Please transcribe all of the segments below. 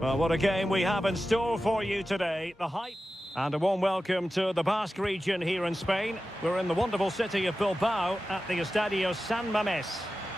Well, what a game we have in store for you today. The hype. And a warm welcome to the Basque region here in Spain. We're in the wonderful city of Bilbao at the Estadio San Mamés.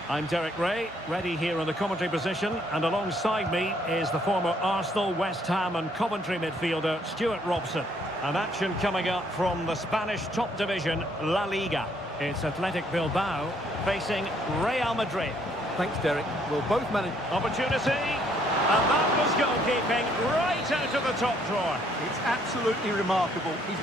I'm Derek Ray, ready here in the commentary position, and alongside me is the former Arsenal, West Ham and Coventry midfielder Stuart Robson. An action coming up from the Spanish top division, La Liga. It's Athletic Bilbao facing Real Madrid. Thanks, Derek. We'll both manage... Opportunity, and that was goalkeeping right out of the top drawer. It's absolutely remarkable. His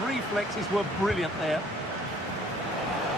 reflexes were brilliant there.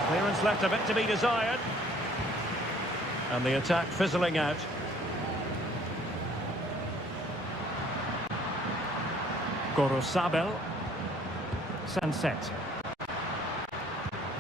Clearance left a bit to be desired. And the attack fizzling out. Gorosabel. Sunset.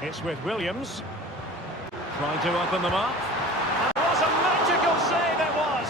It's with Williams. Trying to open them up. And what a magical save it was!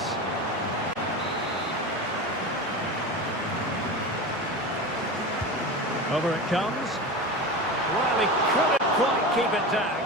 Over it comes. Well, he couldn't quite keep it down.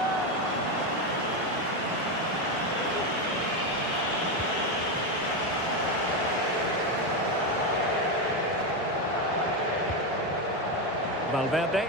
Valverde.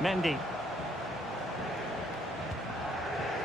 Mendy.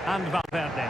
And Valverde.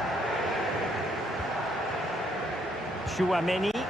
Chouameni.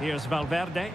Here's Valverde.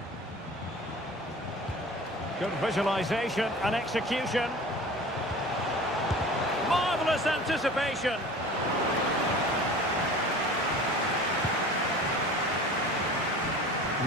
Good visualization and execution. Marvellous anticipation.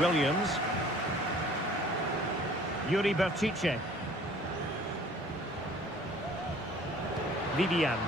Williams. Yuri Bertice. Vivian.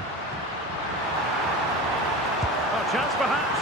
A chance perhaps.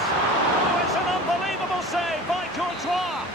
Oh, it's an unbelievable save by Courtois.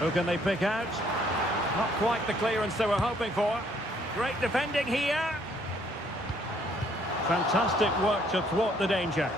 Who can they pick out? Not quite the clearance they were hoping for. Great defending here. Fantastic work to thwart the danger.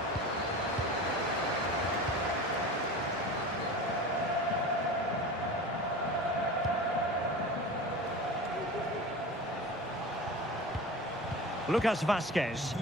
Lucas Vázquez.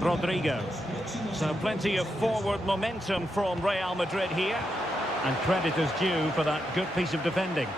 Rodrigo. So plenty of forward momentum from Real Madrid here. And credit is due for that good piece of defending.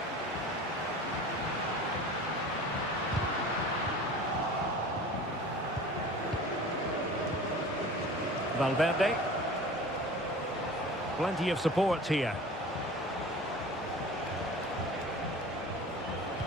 Valverde. Plenty of support here.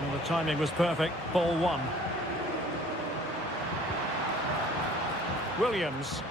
Well, the timing was perfect. Ball one. Williams.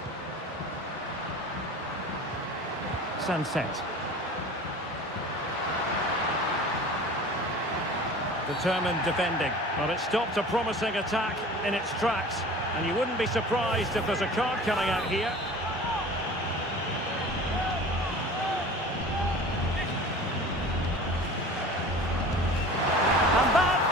Sunset. Determined defending. Well, it stopped a promising attack in its tracks. And you wouldn't be surprised if there's a card coming out here.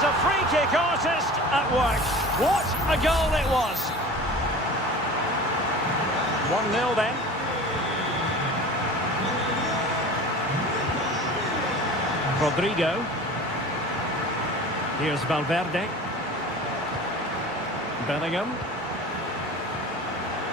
A free kick artist at work. What a goal it was. 1-0 then. Rodrigo. Here's Valverde. Bellingham.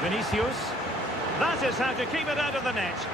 Vinicius. That is how to keep it out of the net.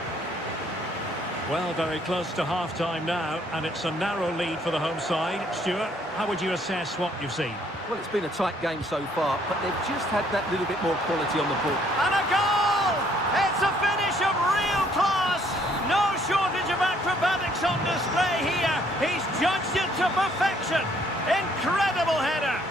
Well, very close to half-time now, and it's a narrow lead for the home side. Stuart, how would you assess what you've seen? Well, it's been a tight game so far, but they've just had that little bit more quality on the ball. And a goal! It's a finish of real class! No shortage of acrobatics on display here. He's judged it to perfection. Incredible header.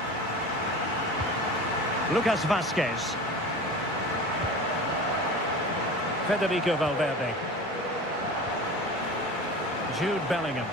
Lucas Vázquez. Federico Valverde. Jude Bellingham.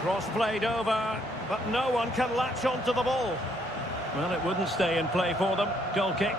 Cross played over, but no one can latch onto the ball. Well, it wouldn't stay in play for them. Goal kick.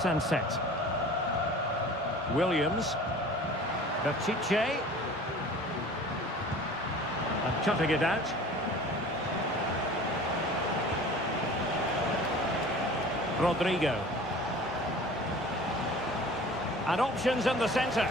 Sunset. Williams. Bertice. And cutting it out. Rodrigo. And options in the centre.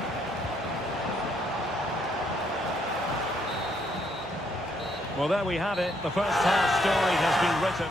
Well, there we have it. The first half story has been written.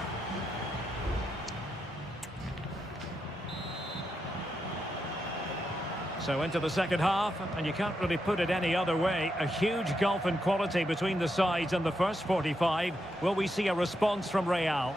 So into the second half, and you can't really put it any other way. A huge gulf in quality between the sides in the first 45. Will we see a response from Real?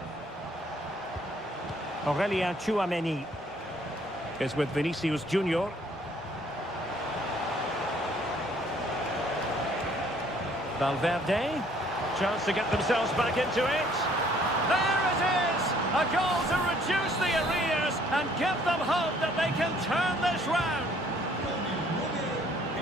Aurelien Tchouameni is with Vinicius Junior. Valverde. Chance to get themselves back into it. There it is! A goal to reduce the arrears and give them hope that they can turn this round.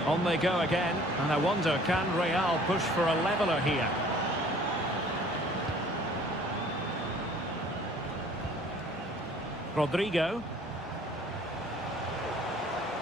On they go again, and I wonder, can Real push for a leveller here? Rodrigo.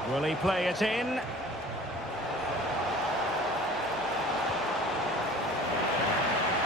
Will he play it in?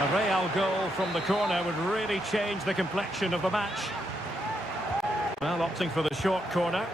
A Real goal from the corner would really change the complexion of the match. Well, opting for the short corner.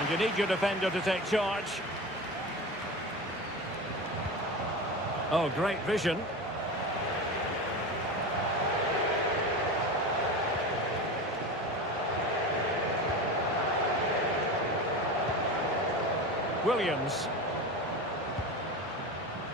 And you need your defender to take charge. Oh, great vision. Williams.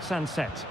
Sunset.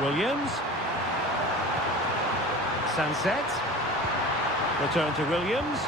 Williams. Sunset. Return to Williams.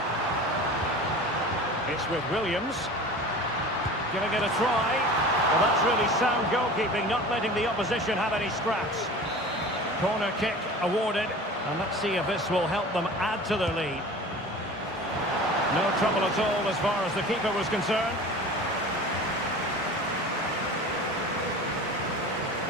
It's with Williams. Giving it a try. Well, that's really sound goalkeeping, not letting the opposition have any scraps. Corner kick awarded. And let's see if this will help them add to their lead. No trouble at all as far as the keeper was concerned.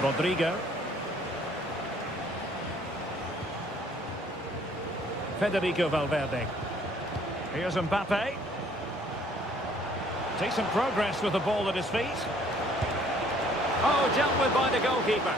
Rodrigo. Federico Valverde. Here's Mbappe. Decent progress with the ball at his feet. Oh, dealt with by the goalkeeper.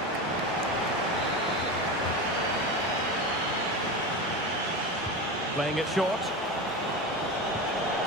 Playing it short.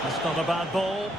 That's not a bad ball.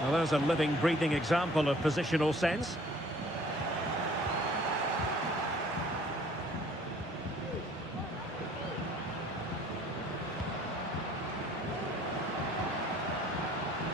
Well, there's a living, breathing example of positional sense.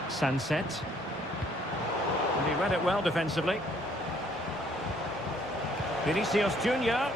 Sunset. And he read it well defensively. Vinicius Junior.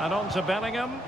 And on to Bellingham.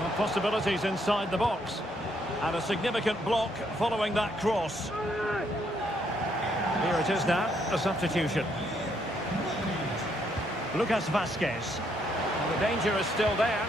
Well, possibilities inside the box. And a significant block following that cross. Here it is now, a substitution. Lucas Vazquez. And the danger is still there.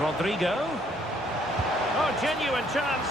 Rodrigo. Oh, genuine chance.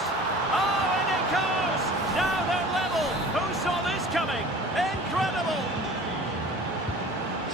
Oh, and it goes! Now they're level. Who saw this coming? Incredible!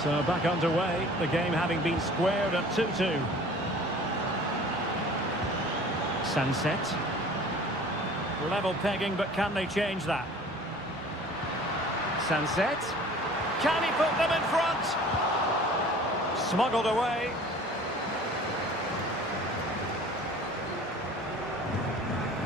So back underway, the game having been squared at 2-2. Sunset. Level pegging, but can they change that? Sunset. Can he put them in front? Smuggled away.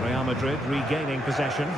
Real Madrid regaining possession.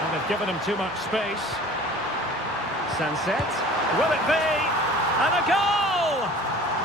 And they've given him too much space. Sunset. Will it be? And a goal!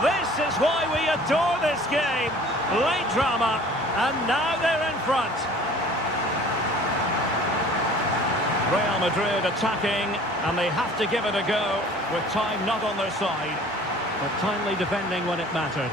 This is why we adore this game. Late drama, and now they're in front. Real Madrid attacking, and they have to give it a go, with time not on their side, but timely defending when it mattered.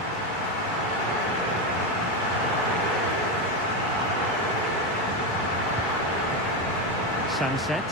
Sunset.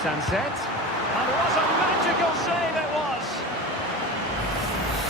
Sunset. And what a magical save it was!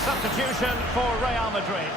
Substitution for Real Madrid.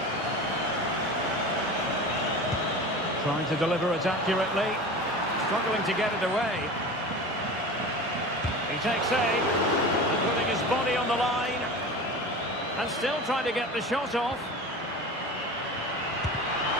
Trying to deliver it accurately. Struggling to get it away. He takes aim. And putting his body on the line. And still trying to get the shot off.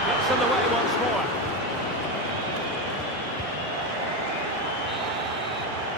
Gets in the way once more.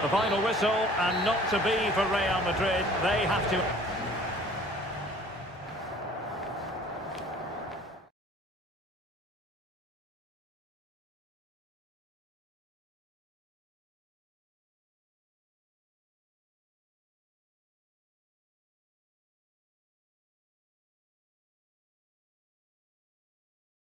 The final whistle, and not to be for Real Madrid. They have to...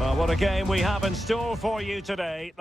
Well, what a game we have in store for you today.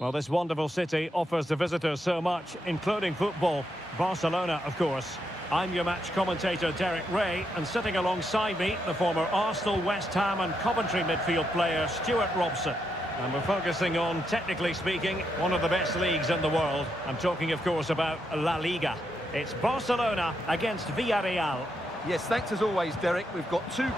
Well, this wonderful city offers the visitors so much, including football. Barcelona, of course. I'm your match commentator, Derek Ray, and sitting alongside me, the former Arsenal, West Ham and Coventry midfield player, Stuart Robson. And we're focusing on, technically speaking, one of the best leagues in the world. I'm talking, of course, about La Liga. It's Barcelona against Villarreal. Yes, thanks as always, Derek. We've got two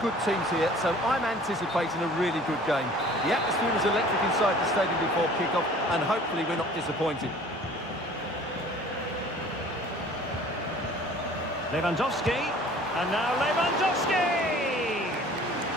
good teams here, so I'm anticipating a really good game. The atmosphere is electric inside the stadium before kick-off, and hopefully we're not disappointed. Lewandowski, and now Lewandowski!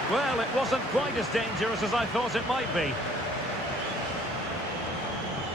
Well, it wasn't quite as dangerous as I thought it might be.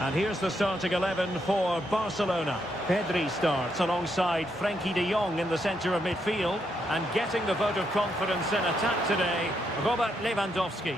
And here's the starting 11 for Barcelona. Pedri starts alongside Frenkie de Jong in the centre of midfield. And getting the vote of confidence in attack today, Robert Lewandowski.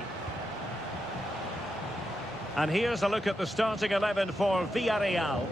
And here's a look at the starting 11 for Villarreal.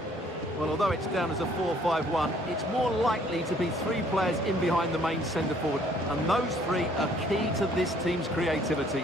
Well, although it's down as a 4-5-1, it's more likely to be three players in behind the main centre-forward. And those three are key to this team's creativity.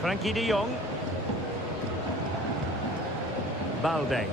Frenkie de Jong. Balde.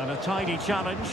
And a tidy challenge.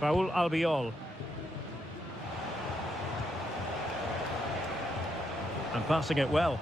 Raul Albiol. And passing it well.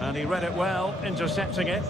And he read it well, intercepting it.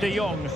De Jong.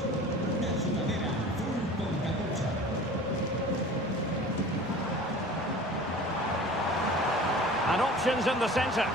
And options in the centre.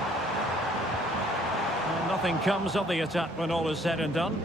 Well, nothing comes of the attack when all is said and done.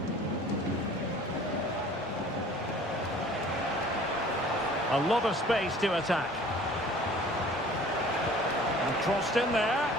A lot of space to attack. And crossed in there.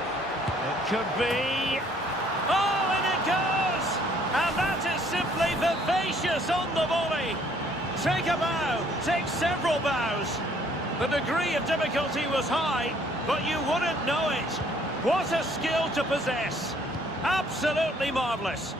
It could be... Oh, and it goes! And that is simply vivacious on the volley. Take a bow, take several bows. The degree of difficulty was high, but you wouldn't know it. What a skill to possess. Absolutely marvellous.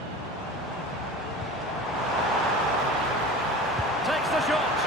Takes the shot.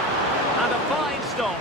And a fine stop.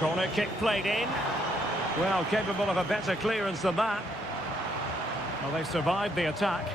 Corner kick played in. Well, capable of a better clearance than that. Well, they survived the attack.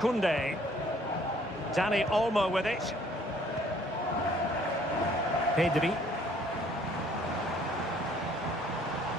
Koundé. Dani Olmo with it. Pedri.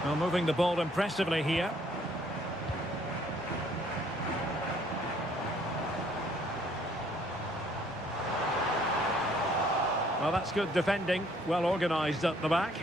Well, moving the ball impressively here. Well, that's good defending. Well organised at the back.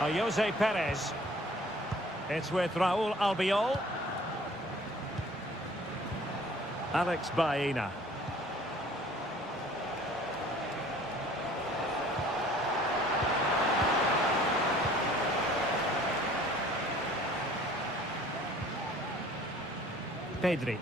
Jose Perez. It's with Raúl Albiol. Alex Baena. Pedri.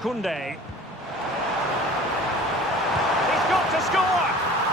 Koundé. He's got to score!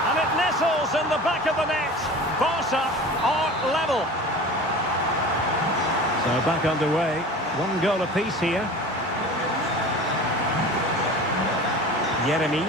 And it nestles in the back of the net. Barca are level. So back underway. One goal apiece here. Yeremy.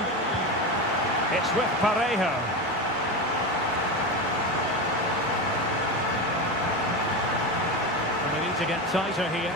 It's with Parejo. And they need to get tighter here.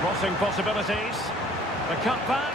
Crossing possibilities. The cut back.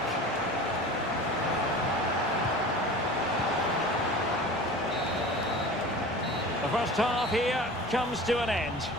The first half here comes to an end.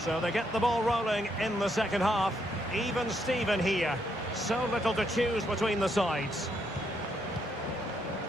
So they get the ball rolling in the second half. Even Steven here. So little to choose between the sides.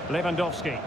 Lewandowski.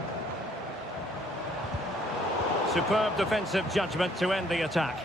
Superb defensive judgment to end the attack.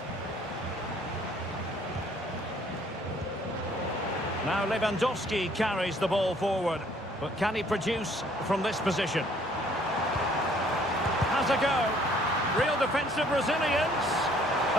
Now Lewandowski carries the ball forward, but can he produce from this position? Has a go. Real defensive resilience.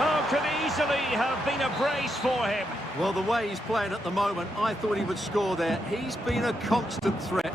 Oh, could easily have been a brace for him. Well, the way he's playing at the moment, I thought he would score there. He's been a constant threat.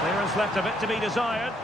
Clearance left a bit to be desired.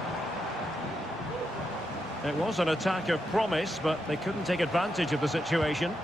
It was an attack of promise, but they couldn't take advantage of the situation.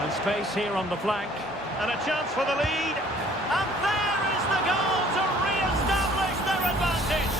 And space here on the flank. And a chance for the lead. And there is the goal to re-establish their advantage.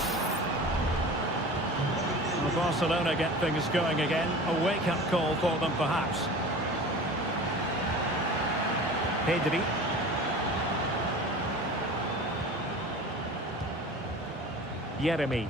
Well, Barcelona get things going again. A wake-up call for them, perhaps. Pedri. Yeremy.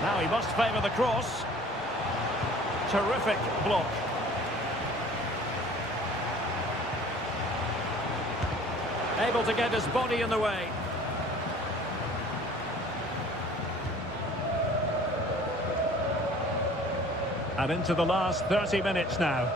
Now he must favour the cross. Terrific block. Able to get his body in the way. And into the last 30 minutes now.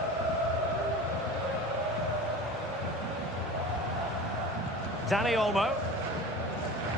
Dani Olmo.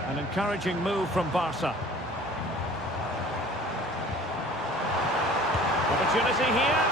An encouraging move from Barca. Opportunity here.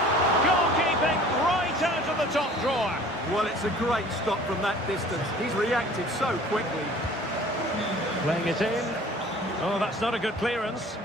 Goalkeeping right out of the top drawer. Well, it's a great stop from that distance. He's reacted so quickly. Playing it in. Oh, that's not a good clearance.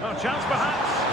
No chance perhaps.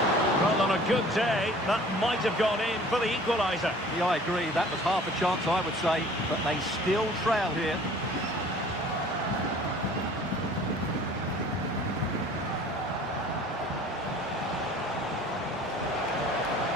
Well, on a good day, that might have gone in for the equaliser. Yeah, I agree. That was half a chance, I would say. But they still trail here.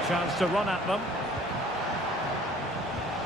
Chance to run at them.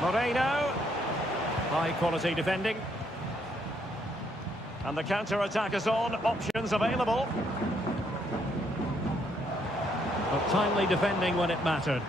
Moreno. High quality defending. And the counter-attack is on. Options available. But timely defending when it mattered.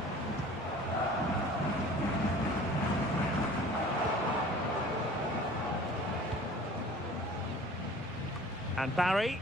And Barry.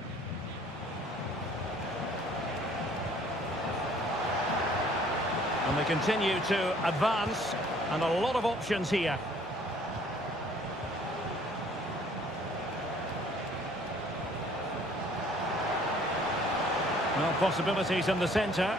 And they continue to advance, and a lot of options here. Well, possibilities in the centre.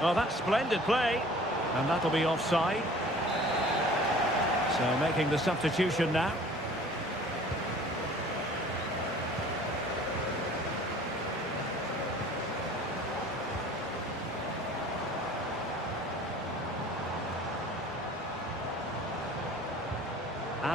Oh, that's splendid play. And that'll be offside. So making the substitution now.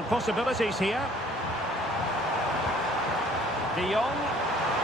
And possibilities here. De Jong.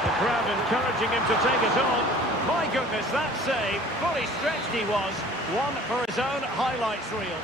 The crowd encouraging him to take it on. My goodness, that save. Fully stretched he was. One for his own highlights reel.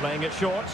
Playing it short.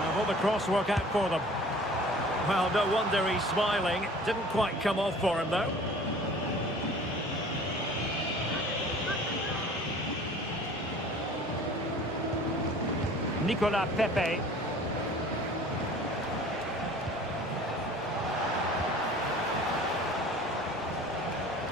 Now will the cross work out for them? Well, no wonder he's smiling. Didn't quite come off for him, though. Nicolas Pepe.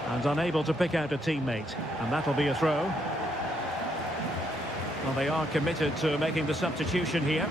And unable to pick out a teammate. And that'll be a throw. Well, they are committed to making the substitution here.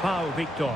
Pau Victor.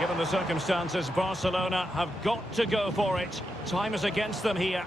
Given the circumstances, Barcelona have got to go for it. Time is against them here.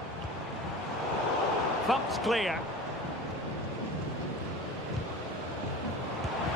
Thump's clear.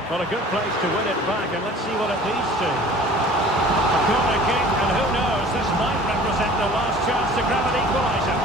Well, a good place to win it back, and let's see what it leads to. A corner kick, and who knows, this might represent the last chance to grab an equaliser.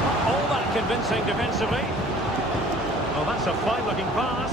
Not all that convincing defensively. Oh, that's a fine-looking pass.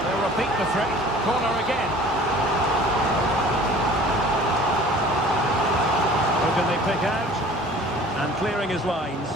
They'll repeat the trick. Corner again. Who can they pick out? And clearing his lines.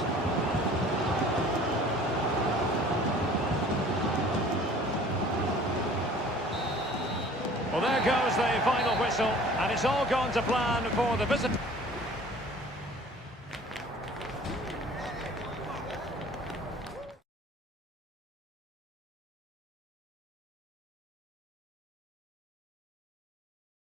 Well, there goes the final whistle, and it's all gone to plan for the visit.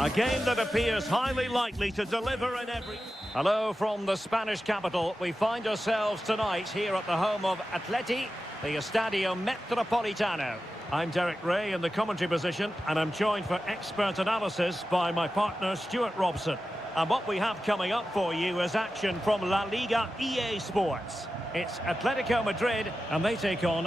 A game that appears highly likely to deliver in every... Hello from the Spanish capital. We find ourselves tonight here at the home of Atleti, the Estadio Metropolitano. I'm Derek Ray in the commentary position, and I'm joined for expert analysis by my partner Stuart Robson. And what we have coming up for you is action from La Liga EA Sports. It's Atletico Madrid, and they take on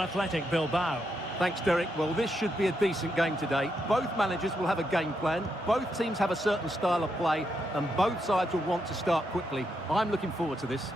Athletic Bilbao. Thanks, Derek. Well, this should be a decent game today. Both managers will have a game plan. Both teams have a certain style of play, and both sides will want to start quickly. I'm looking forward to this.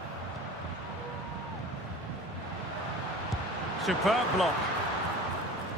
Superb block.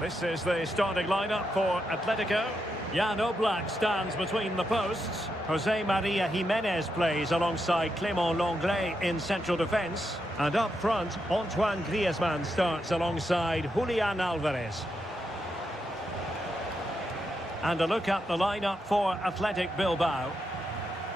This is the starting lineup for Atletico. Jan Oblak stands between the posts. Jose Maria Jimenez plays alongside Clément Lenglet in central defence. And up front, Antoine Griezmann starts alongside Julian Alvarez. And a look at the lineup for Athletic Bilbao.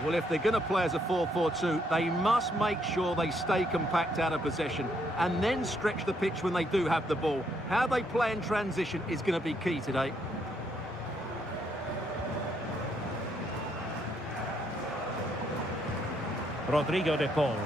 Well, if they're going to play as a 4-4-2, they must make sure they stay compact out of possession and then stretch the pitch when they do have the ball. How they play in transition is going to be key today. Rodrigo de Paul.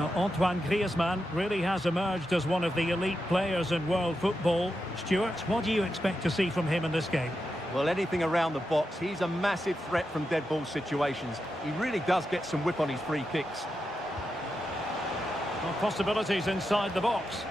Well, Antoine Griezmann really has emerged as one of the elite players in world football. Stuart, what do you expect to see from him in this game? Well, anything around the box. He's a massive threat from dead ball situations. He really does get some whip on his free kicks. Well, possibilities inside the box.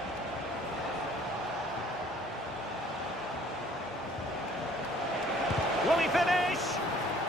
Will he finish?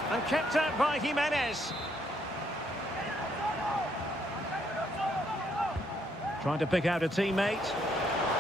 And kept out by Jimenez. Trying to pick out a teammate.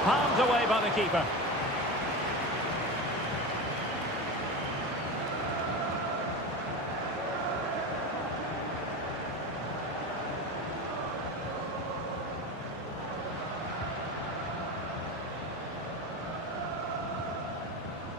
Palmed away by the keeper.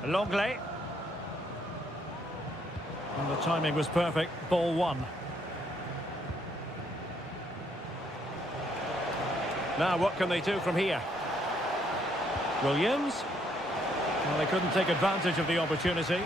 Longley. And the timing was perfect. Ball one. Now what can they do from here? Williams. Well, they couldn't take advantage of the opportunity.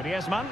Griezmann.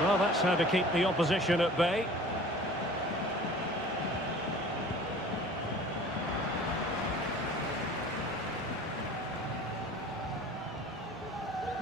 Well, that's how to keep the opposition at bay.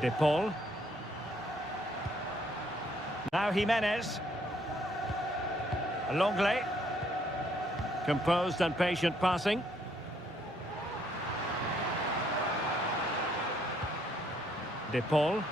De Paul. Now Jimenez. Longley. Composed and patient passing. De Paul.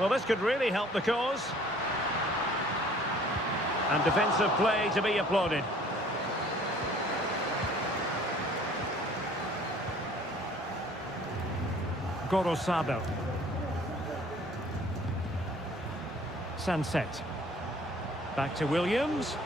Well, this could really help the cause. And defensive play to be applauded. Gorosado. Sunset. Back to Williams.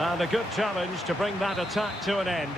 And a good challenge to bring that attack to an end.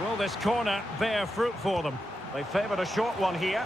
Will this corner bear fruit for them? They favoured a short one here.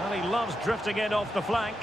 And he loves drifting in off the flank.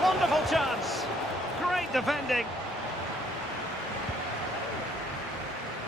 Wonderful chance. Great defending.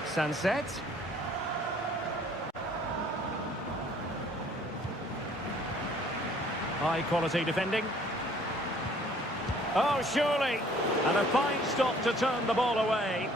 Sunset. High quality defending. Oh, surely. And a fine stop to turn the ball away.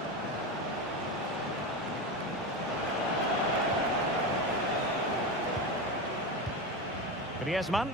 Griezmann.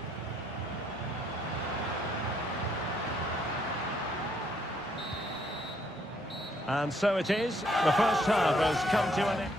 And so it is. The first half has come to an end.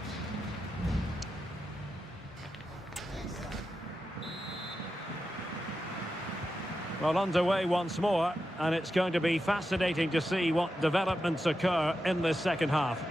Well, underway once more, and it's going to be fascinating to see what developments occur in this second half.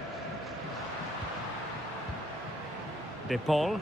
De Paul.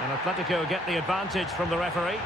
And Atletico get the advantage from the referee.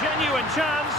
Genuine chance.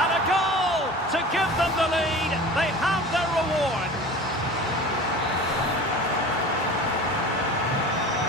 And a goal to give them the lead. They have their reward.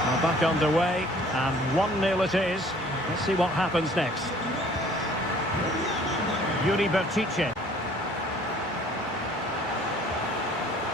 Now back underway, and 1-0 it is. Let's see what happens next. Yuri Berchiche.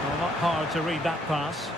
Well, not hard to read that pass.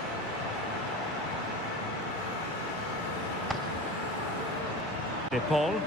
De Paul.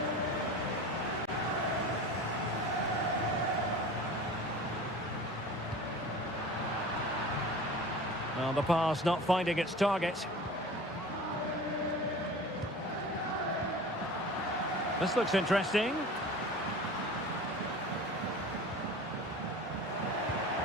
Well, the pass not finding its target. This looks interesting.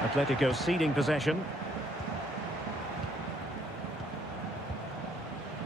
Atletico ceding possession.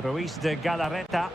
Ruiz de Galarreta.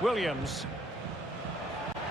Williams.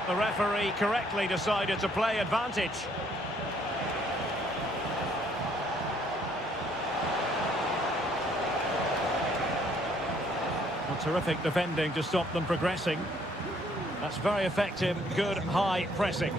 The referee correctly decided to play advantage. Well, terrific defending to stop them progressing. That's very effective, good high pressing.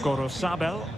Gorosabel.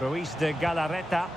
Ruiz de Galarreta.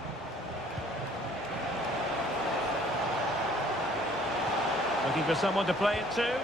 Looking for someone to play it to.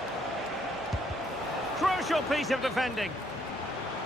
Crucial piece of defending.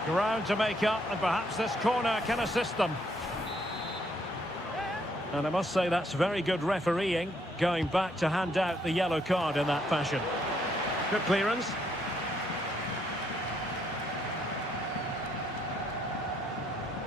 Ground to make up, and perhaps this corner can assist them. And I must say that's very good refereeing, going back to hand out the yellow card in that fashion. Good clearance.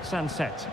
Sunset.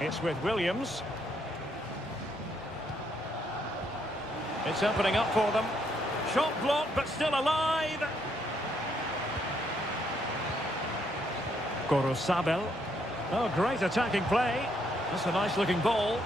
It's with Williams. It's opening up for them. Shot blocked, but still alive. Gorosabel. Oh, great attacking play. That's a nice-looking ball.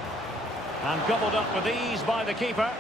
And gobbled up with ease by the keeper.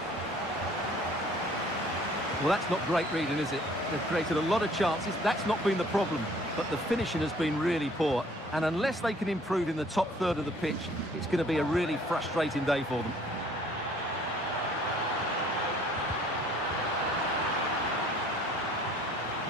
Well, that's not great reading, is it? They've created a lot of chances. That's not been the problem. But the finishing has been really poor. And unless they can improve in the top third of the pitch, it's going to be a really frustrating day for them.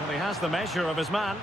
Well, he has the measure of his man.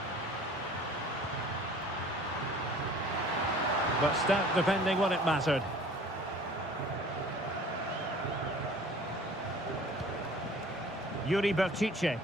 But stout defending when it mattered. Yuri Berchiche.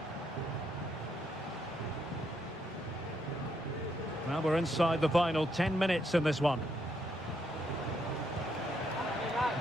Well, we're inside the final 10 minutes in this one.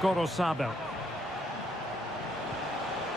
Gorosabel.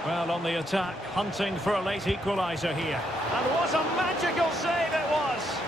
Well, on the attack, hunting for a late equaliser here. And what a magical save it was!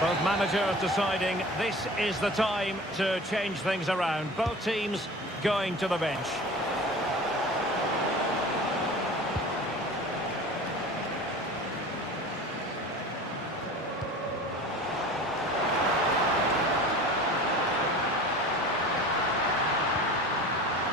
Both managers deciding this is the time to change things around. Both teams going to the bench.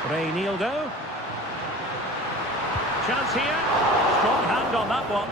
Reinildo. Chance here. Strong hand on that one.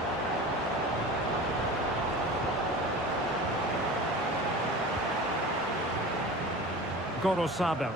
Gorosabel.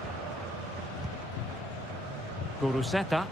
Guruseta.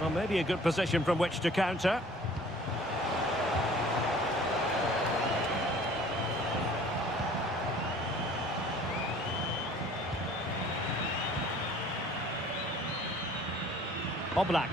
Well, maybe a good position from which to counter. Oblak.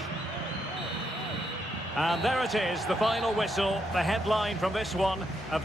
And there it is, the final whistle, the headline from this one of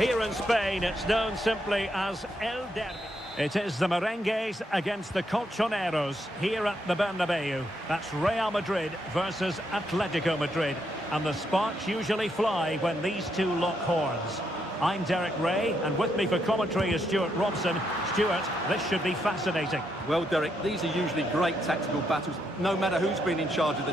Here in Spain, it's known simply as El Derby. It is the Merengues against the Colchoneros here at the Bernabeu. That's Real Madrid versus Atletico Madrid. And the sparks usually fly when these two lock horns. I'm Derek Ray, and with me for commentary is Stuart Robson. Stuart, this should be fascinating. Well, Derek, these are usually great tactical battles, no matter who's been in charge of the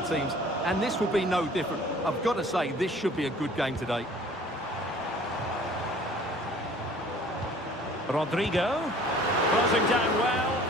teams. And this will be no different. I've got to say, this should be a good game today. Rodrigo, crossing down well.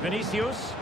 Vinicius.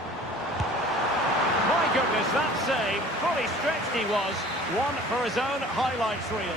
My goodness, that save. Fully stretched he was. One for his own highlights reel.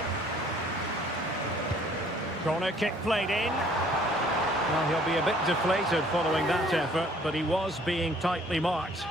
Corner kick played in. Well, he'll be a bit deflated following that effort, but he was being tightly marked.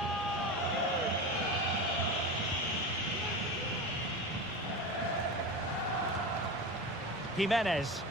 Jimenez.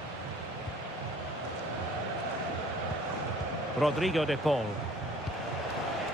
Rodrigo de Paul.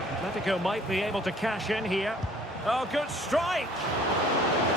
Atletico might be able to cash in here. Oh, good strike!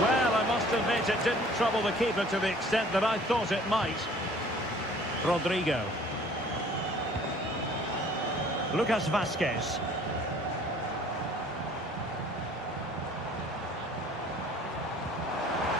Well, I must admit it didn't trouble the keeper to the extent that I thought it might. Rodrigo. Lucas Vazquez.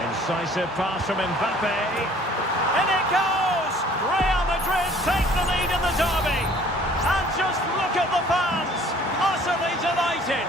Incisive pass from Mbappe. And it goes! Real Madrid take the lead in the derby. And just look at the fans, utterly delighted.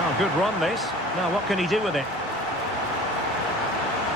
Oh, good run this. Now what can he do with it?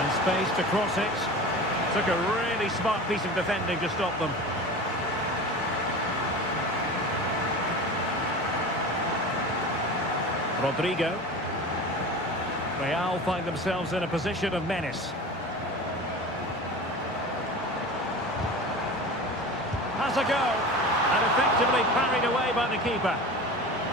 And space to cross it. Took a really smart piece of defending to stop them. Rodrigo. Real find themselves in a position of menace. Has a go, and effectively parried away by the keeper.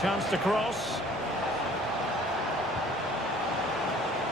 Chance to cross.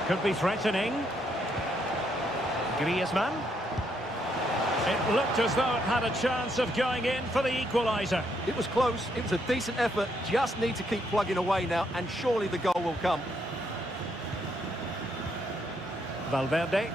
Could be threatening. Griezmann. It looked as though it had a chance of going in for the equaliser. It was close, it was a decent effort, just need to keep plugging away now, and surely the goal will come. Valverde.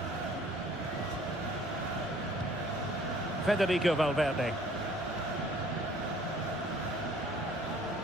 Federico Valverde.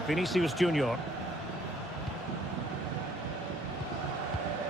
Vinicius Junior.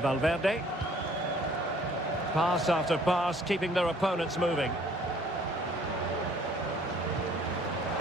Valverde. Pass after pass, keeping their opponents moving.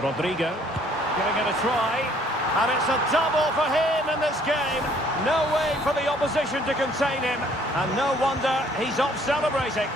Rodrigo, giving it a try, and it's a double for him in this game. No way for the opposition to contain him, and no wonder he's off celebrating.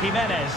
Jimenez.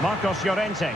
Marcos Llorente.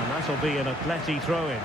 And that'll be an Atleti throw-in.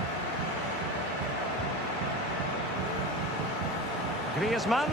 Griezmann.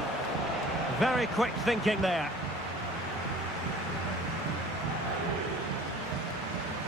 Very quick thinking there.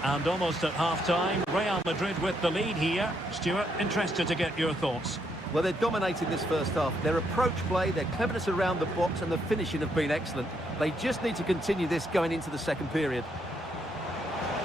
And almost at half-time, Real Madrid with the lead here. Stuart, interested to get your thoughts. Well, they're dominating this first half. Their approach play, their cleverness around the box and the finishing have been excellent. They just need to continue this going into the second period.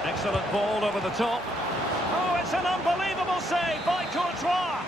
Excellent ball over the top. Oh, it's an unbelievable save by Courtois.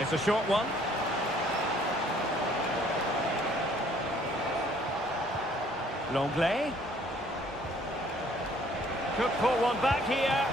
It's a short one. Longley. Could pull one back here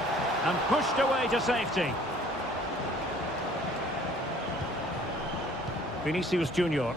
and pushed away to safety. Vinicius Junior.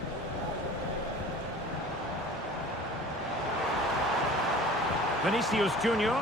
Vinicius Junior.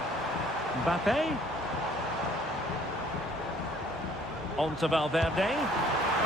Mbappe. On to Valverde.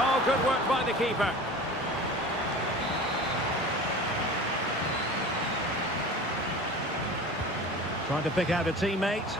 Oh, good work by the keeper. Trying to pick out a teammate.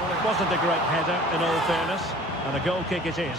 Well, it wasn't a great header, in all fairness, and a goal kick it is.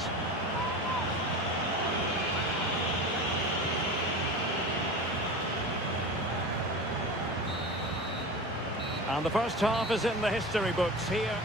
And the first half is in the history books here.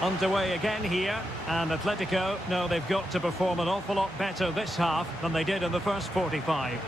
Underway again here, and Atletico know they've got to perform an awful lot better this half than they did in the first 45.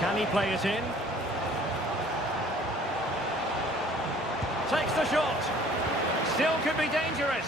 Can he play it in? Takes the shot. Still could be dangerous.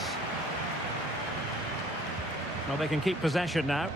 Well, they can keep possession now.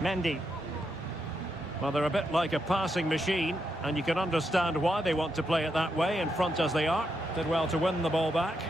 Mendy. Well, they're a bit like a passing machine, and you can understand why they want to play it that way, in front as they are. Did well to win the ball back.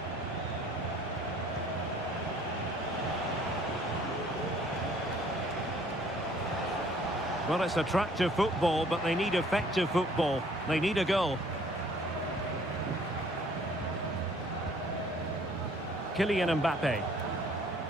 Well, it's attractive football, but they need effective football. They need a goal. Kylian Mbappe.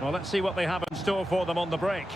Well, let's see what they have in store for them on the break.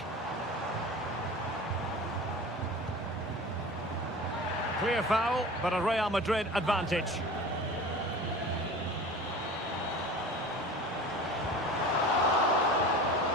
Clear foul, but a Real Madrid advantage.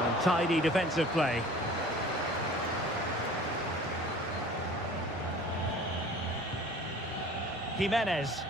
And tidy defensive play. Jimenez.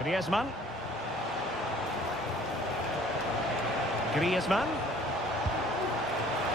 Griezmann. Griezmann.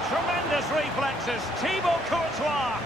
Tremendous reflexes. Thibaut Courtois.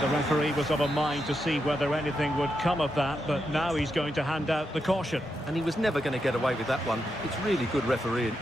The referee was of a mind to see whether anything would come of that, but now he's going to hand out the caution. And he was never going to get away with that one. It's really good refereeing.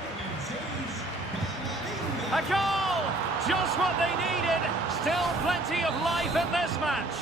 A goal! Just what they needed. Still plenty of life in this match.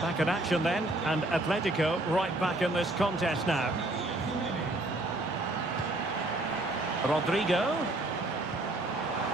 Back in action then, and Atletico right back in this contest now. Rodrigo.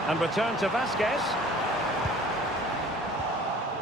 And return to Vasquez.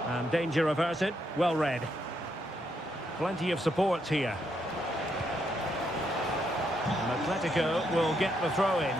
And danger averted. Well read. Plenty of support here. And Atletico will get the throw in.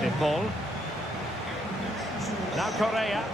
De Paul. Now Correa.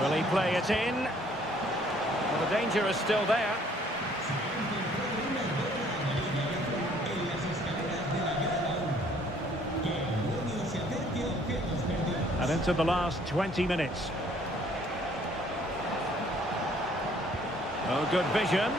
Will he play it in? Well, the danger is still there. And into the last 20 minutes. Oh, good vision.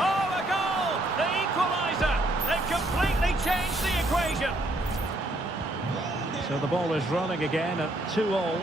Oh, a goal! The equaliser! They've completely changed the equation. So the ball is running again at 2-2.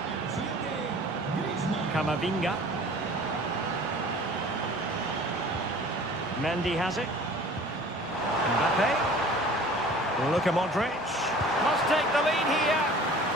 Camavinga. Mendy has it. Mbappe. Luka Modric. Must take the lead here.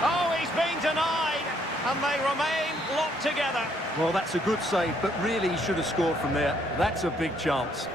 Oh, he's been denied. And they remain locked together. Well, that's a good save, but really he should have scored from there. That's a big chance.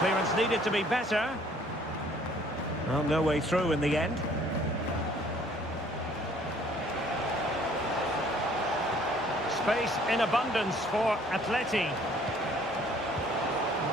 Clearance needed to be better. Well, no way through in the end. Space in abundance for Atleti.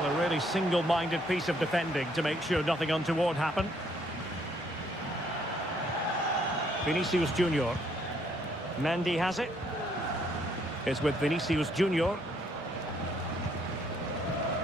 Well, a really single-minded piece of defending to make sure nothing untoward happened. Vinicius Junior. Mendy has it. It's with Vinicius Junior.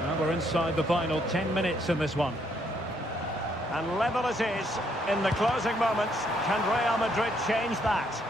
Well, we're inside the final 10 minutes in this one. And level it is in the closing moments. Can Real Madrid change that?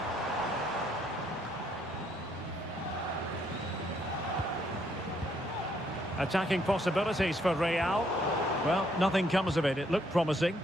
Attacking possibilities for Real. Well, nothing comes of it. It looked promising.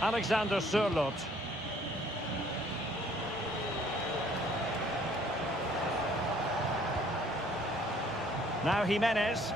Alexander Sørloth. Now Jimenez.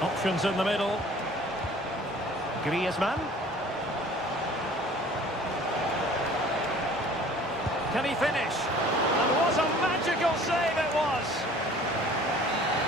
Options in the middle. Griezmann. Can he finish? And what a magical save it was!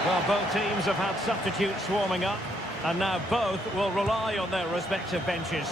Well, both teams have had substitutes warming up, and now both will rely on their respective benches.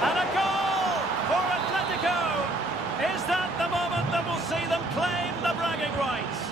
And a goal for Atletico! Is that the moment that will see them claim the bragging rights?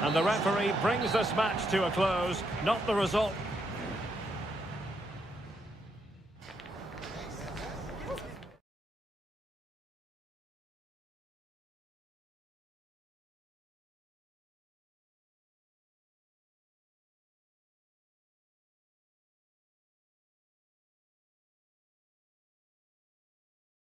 And the referee brings this match to a close, not the result.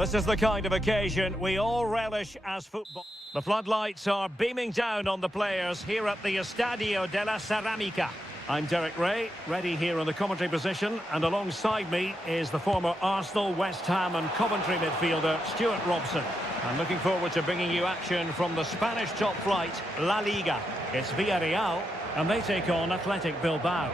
This is the kind of occasion we all relish as football. The floodlights are beaming down on the players here at the Estadio de la Ceramica. I'm Derek Ray, ready here in the commentary position, and alongside me is the former Arsenal, West Ham and Coventry midfielder Stuart Robson. I'm looking forward to bringing you action from the Spanish top flight, La Liga. It's Villarreal, and they take on Athletic Bilbao.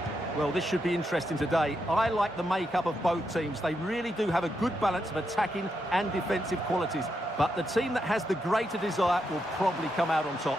Well, this should be interesting today. I like the makeup of both teams. They really do have a good balance of attacking and defensive qualities. But the team that has the greater desire will probably come out on top.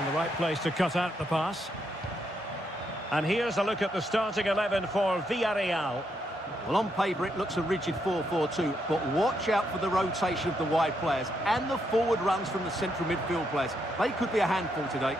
In the right place to cut out the pass. And here's a look at the starting 11 for Villarreal. Well, on paper it looks a rigid 4-4-2, but watch out for the rotation of the wide players and the forward runs from the central midfield players. They could be a handful today.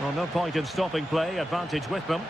Well, no point in stopping play, advantage with them.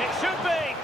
It should be!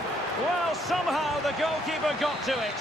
Well, somehow the goalkeeper got to it.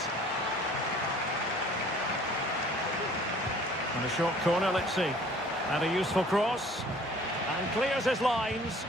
And a short corner, let's see. And a useful cross. And clears his lines.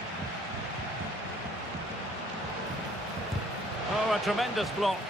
Oh, a tremendous block.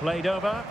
Played over.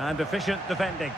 And efficient defending.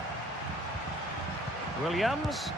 Williams.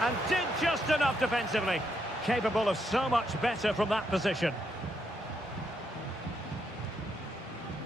And did just enough defensively. Capable of so much better from that position.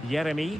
Jeremy.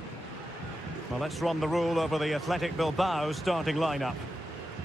Well, let's run the rule over the Athletic Bilbao starting lineup.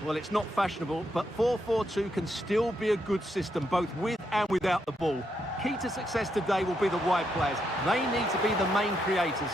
Well, it's not fashionable, but 4-4-2 can still be a good system, both with and without the ball. Key to success today will be the wide players. They need to be the main creators.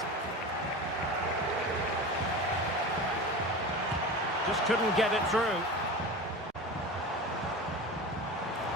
Just couldn't get it through.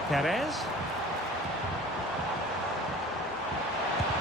Perez.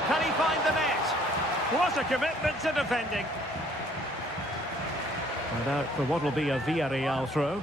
Can he find the net? What a commitment to defending. And out for what will be a Villarreal throw.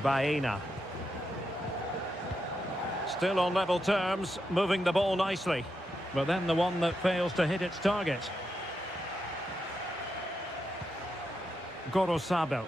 Baena. Still on level terms, moving the ball nicely. But then the one that fails to hit its target. Gorosabel.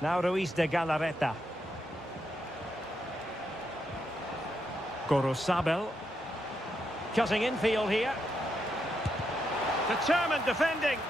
Now Ruiz de Galarreta. Gorosabel. Cutting infield here. Determined defending.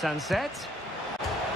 Sunset.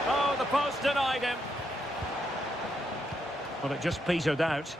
Oh, the post denied him. Well, it just petered out.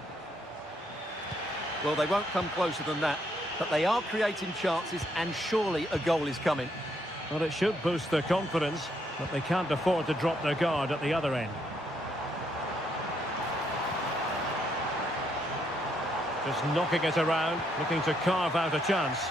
Well, they won't come closer than that, but they are creating chances, and surely a goal is coming. Well, it should boost their confidence, but they can't afford to drop their guard at the other end. Just knocking it around, looking to carve out a chance.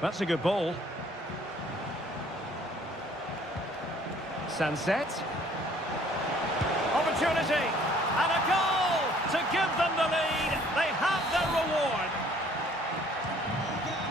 That's a good ball. Sunset. Opportunity. And a goal to give them the lead. They have their reward.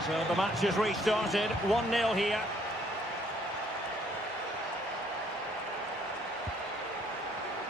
So the match has restarted. 1-0 here.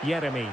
Jeremy.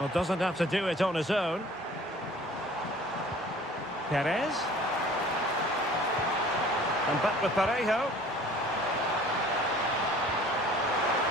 Well, doesn't have to do it on his own. Perez. And back with Parejo.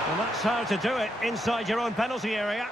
Well, that's how to do it inside your own penalty area.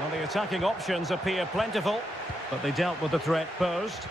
Well, the attacking options appear plentiful, but they dealt with the threat posed.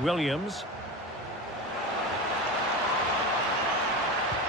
Williams.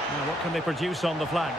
Now, what can they produce on the flank?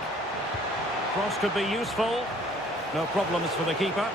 Cross could be useful. No problems for the keeper.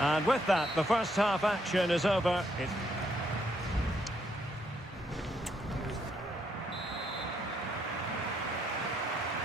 And with that, the first half action is over.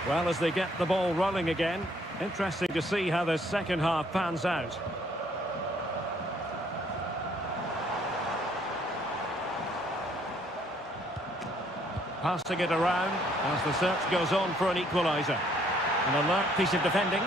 Well, as they get the ball rolling again, interesting to see how the second half pans out. Passing it around as the search goes on for an equaliser. An alert piece of defending.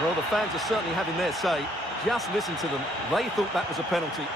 Well, the fans are certainly having their say. Just listen to them. They thought that was a penalty.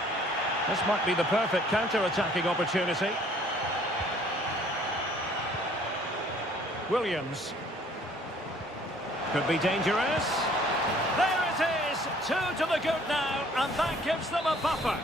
This might be the perfect counter-attacking opportunity. Williams. Could be dangerous. There it is! 2 to the good now, and that gives them a buffer.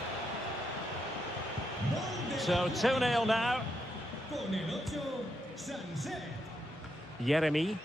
So 2-0 now. Jeremy.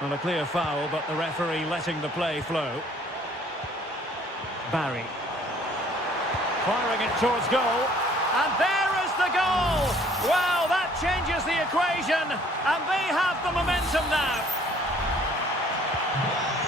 Well, a clear foul, but the referee letting the play flow. Barry. Firing it towards goal. And there is the goal! Well, that changes the equation, and they have the momentum now.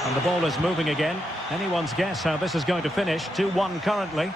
And the ball is moving again. Anyone's guess how this is going to finish. 2-1 currently.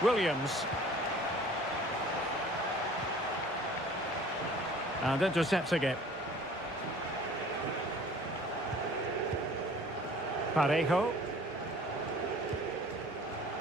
Williams. And intercepting it. Parejo.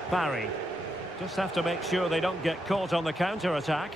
Barry. Just have to make sure they don't get caught on the counter-attack.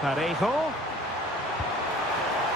Parejo.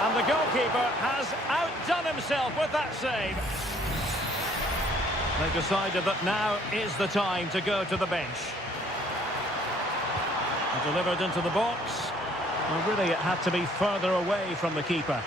And the goalkeeper has outdone himself with that save. They've decided that now is the time to go to the bench. And delivered into the box. Well, really, it had to be further away from the keeper.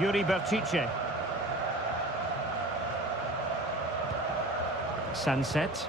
Yuri Bertice. Sunset.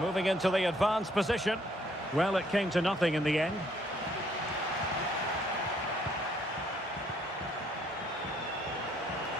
Moving into the advanced position. Well, it came to nothing in the end.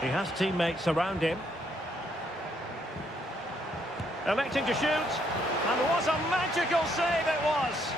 He has teammates around him. Electing to shoot. And what a magical save it was!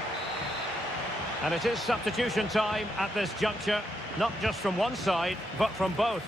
And it is substitution time at this juncture. Not just from one side, but from both.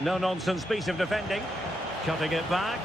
No-nonsense piece of defending. Cutting it back.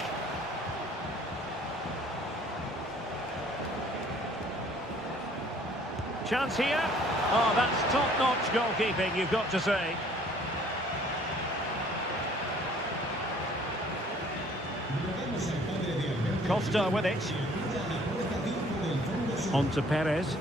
Chance here. Oh, that's top-notch goalkeeping, you've got to say. Costa with it. On to Perez.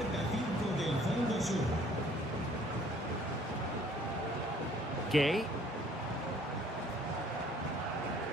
Gay.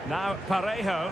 Now Parejo.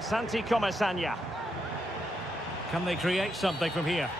Santi Comesaña. Can they create something from here?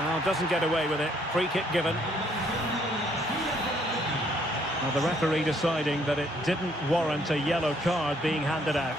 Oh, doesn't get away with it. Free kick given. Well, the referee deciding that it didn't warrant a yellow card being handed out.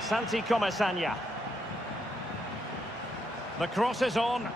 Santi Comesaña. The cross is on.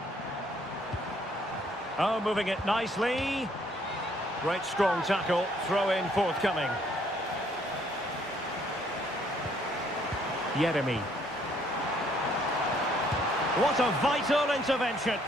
Oh, moving it nicely. Great strong tackle. Throw in forthcoming. Jeremy. What a vital intervention.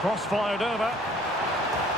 Cross fired over.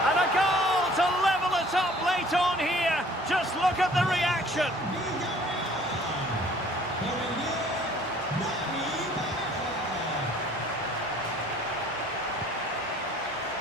And a goal to level it up late on here. Just look at the reaction.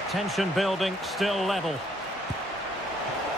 Tension building, still level.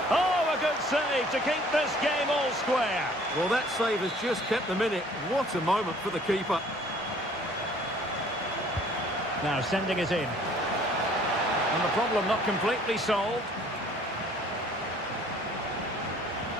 Oh, a good save to keep this game all square. Well, that save has just kept them in it. What a moment for the keeper. Now sending it in. And the problem not completely solved.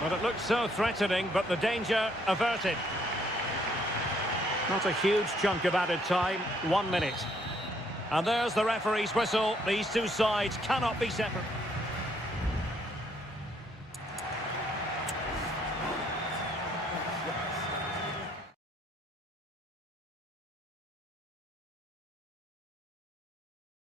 But it looked so threatening, but the danger averted. Not a huge chunk of added time, 1 minute. And there's the referee's whistle. These two sides cannot be separate.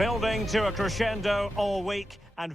Building to a crescendo all week and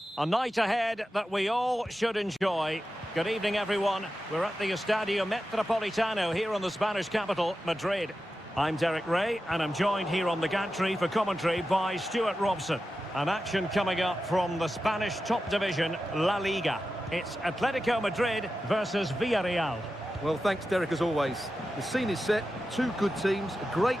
a night ahead that we all should enjoy. Good evening, everyone. We're at the Estadio Metropolitano here in the Spanish capital, Madrid. I'm Derek Ray, and I'm joined here on the gantry for commentary by Stuart Robson. An action coming up from the Spanish top division, La Liga. It's Atletico Madrid versus Villarreal. Well, thanks, Derek, as always. The scene is set, two good teams, a great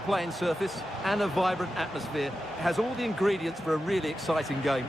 playing surface and a vibrant atmosphere. It has all the ingredients for a really exciting game.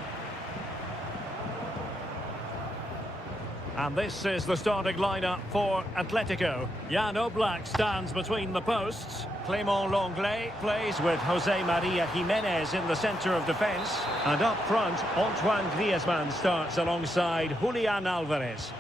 And this is the starting lineup for Atletico. Jan Oblak stands between the posts. Clément Lenglet plays with Jose Maria Jimenez in the centre of defence. And up front, Antoine Griezmann starts alongside Julian Alvarez.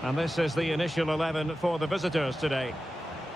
And this is the initial 11 for the visitors today.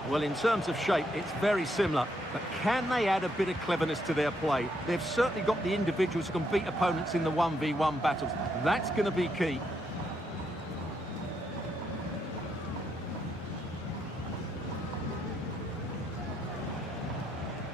Well, in terms of shape, it's very similar. But can they add a bit of cleverness to their play? They've certainly got the individuals who can beat opponents in the 1v1 battles. That's going to be key.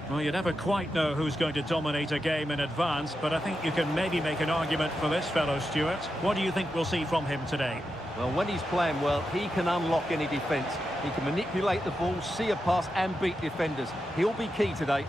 Well, you never quite know who's going to dominate a game in advance, but I think you can maybe make an argument for this fellow, Stuart. What do you think we'll see from him today? Well, when he's playing well, he can unlock any defence. He can manipulate the ball, see a pass and beat defenders. He'll be key today.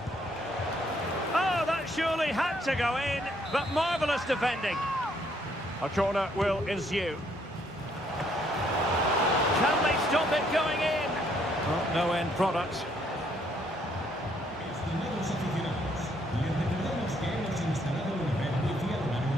Oh, that surely had to go in, but marvellous defending. A corner will ensue. Can they stop it going in? Oh, no end product.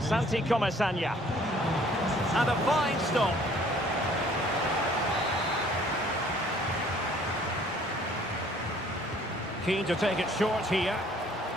Santi Comesaña. And a fine stop. Keen to take it short here.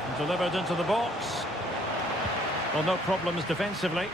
And delivered into the box. Well, no problems defensively.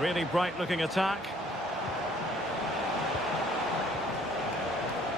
Really bright-looking attack.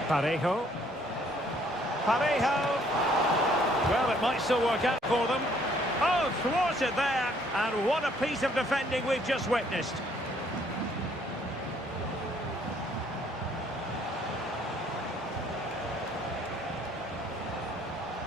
Parejo. Parejo! Well, it might still work out for them. Oh, thwarted there. And what a piece of defending we've just witnessed.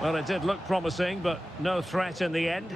Well, it did look promising, but no threat in the end.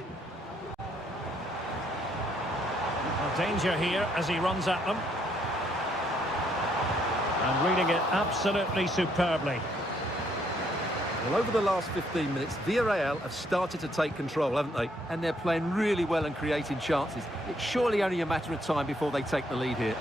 Well, danger here as he runs at them. And reading it absolutely superbly. Well, over the last 15 minutes, Villarreal have started to take control, haven't they? And they're playing really well and creating chances. It's surely only a matter of time before they take the lead here.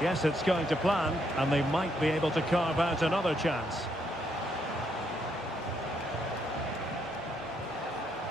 Yes, it's going to plan, and they might be able to carve out another chance.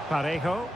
Parejo.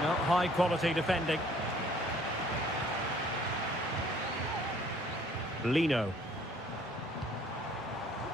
No, high-quality defending. Lino.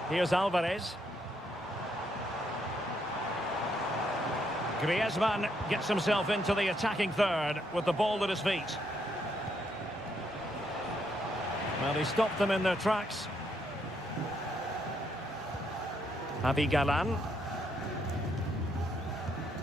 Here's Alvarez. Griezmann gets himself into the attacking third with the ball at his feet. Well, he stopped them in their tracks. Javi Galan.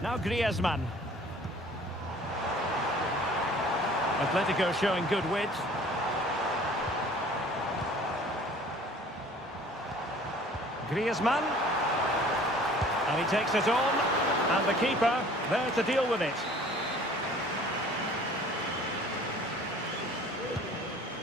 Now Griezmann. Atletico showing good width. Griezmann, and he takes it on, and the keeper there to deal with it.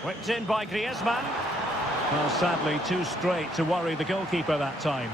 Whipped in by Griezmann. Well, sadly, too straight to worry the goalkeeper that time.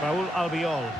Raúl Albiol.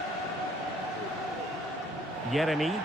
Yeremy.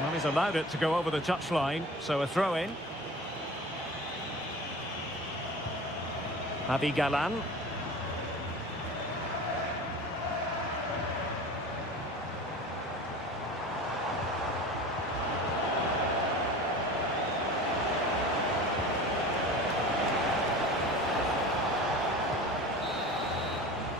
Well, he's allowed it to go over the touchline, so a throw-in. Javi Galan.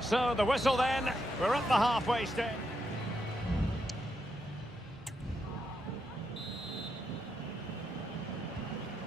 So the whistle then, we're at the halfway stage.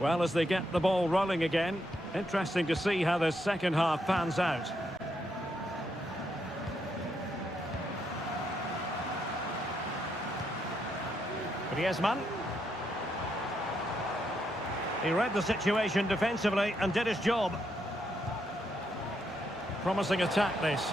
Well, as they get the ball rolling again, interesting to see how the second half pans out. Griezmann. He read the situation defensively and did his job. Promising attack, this.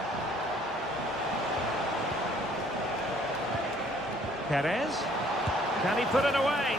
Perez. Can he put it away?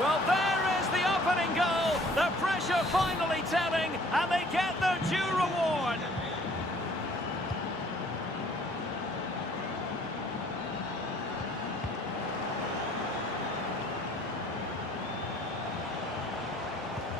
Well, there is the opening goal. The pressure finally telling, and they get their due reward.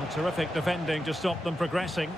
A terrific defending to stop them progressing.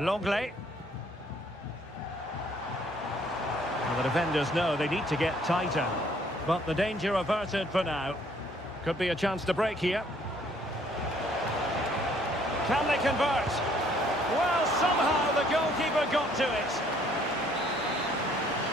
Longley. Well, the defenders know they need to get tighter, but the danger averted for now. Could be a chance to break here. Can they convert? Well, somehow the goalkeeper got to it.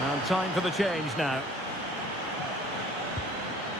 And time for the change now.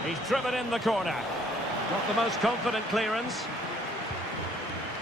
He's driven in the corner. Not the most confident clearance.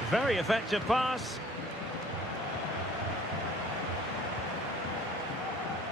Very effective pass.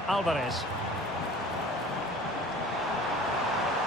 Alvarez.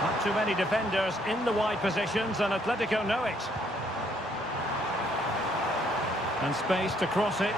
Not too many defenders in the wide positions, and Atletico know it. And space to cross it.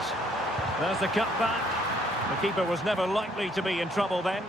There's the cut back. The keeper was never likely to be in trouble then.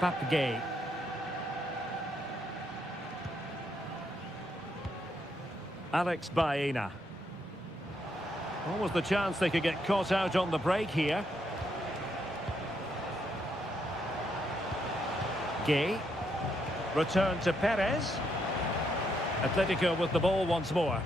Papgay. Alex Baena. What was the chance they could get caught out on the break here? Gay. Return to Perez. Atletico with the ball once more.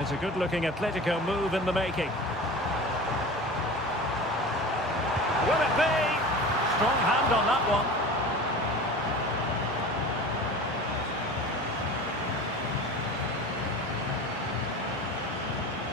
It's a good-looking Atletico move in the making. Will it be? Strong hand on that one.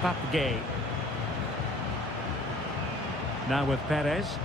Papgay. Now with Perez.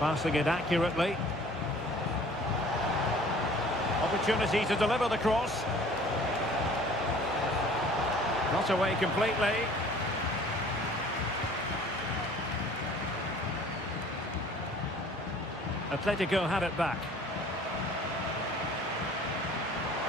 Passing it accurately. Opportunity to deliver the cross. Not away completely. Atletico had it back.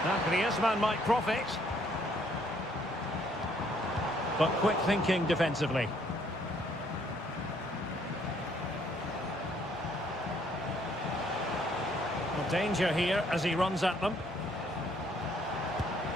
Now Griezmann might profit. But quick thinking defensively. Well, danger here as he runs at them.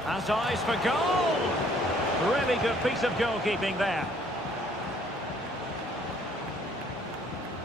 Has eyes for goal! Really good piece of goalkeeping there.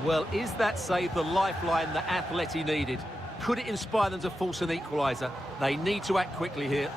Well, is that save the lifeline that Atleti needed? Could it inspire them to force an equaliser? They need to act quickly here.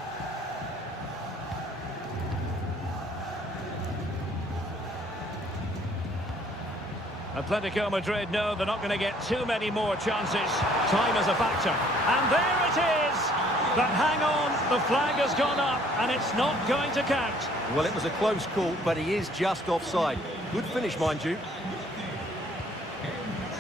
Atletico Madrid know they're not going to get too many more chances. Time is a factor. And there it is! But hang on, the flag has gone up and it's not going to count. Well, it was a close call, but he is just offside. Good finish, mind you.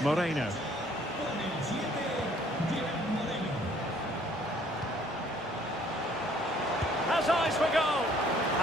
Moreno. Has eyes for goal.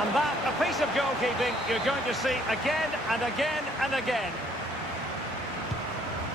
And that, a piece of goalkeeping you're going to see again and again and again.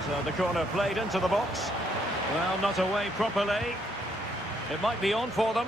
So the corner played into the box. Well, not away properly. It might be on for them.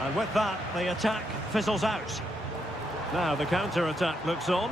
And with that, the attack fizzles out. Now the counter-attack looks on.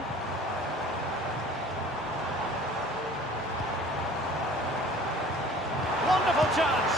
Wonderful chance.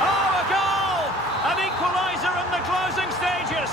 Oh, a goal! An equaliser in the closing stages.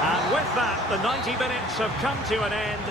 And with that, the 90 minutes have come to an end.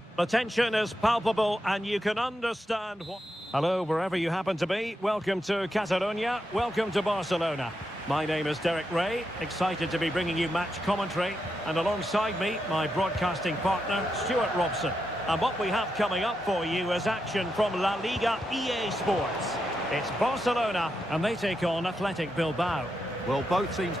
The tension is palpable and you can understand what... Hello, wherever you happen to be. Welcome to Catalonia. Welcome to Barcelona. My name is Derek Ray, excited to be bringing you match commentary. And alongside me, my broadcasting partner, Stuart Robson. And what we have coming up for you is action from La Liga EA Sports. It's Barcelona, and they take on Athletic Bilbao. Well, both teams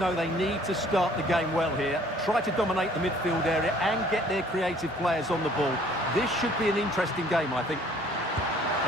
know they need to start the game well here. Try to dominate the midfield area and get their creative players on the ball. This should be an interesting game, I think.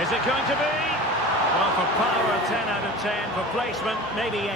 Is it going to be? Well, for power, 10 out of 10. For placement, maybe 8.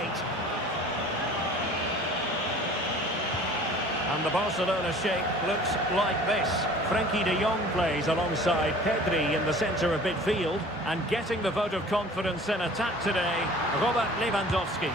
And the Barcelona shape looks like this. Frenkie de Jong plays alongside Pedri in the centre of midfield. And getting the vote of confidence in attack today, Robert Lewandowski.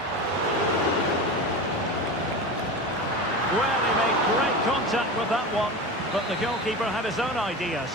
Well, he made great contact with that one, but the goalkeeper had his own ideas.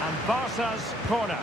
And Barca's corner.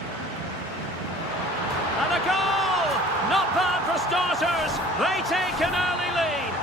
And a goal! Not bad for starters. They take an early lead.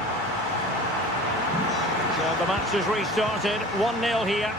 So the match is restarted. 1-0 here.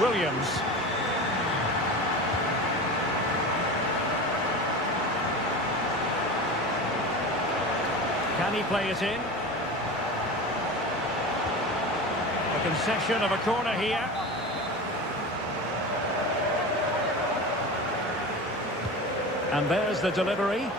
Williams. Can he play it in? A concession of a corner here. And there's the delivery.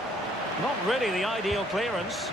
Not really the ideal clearance.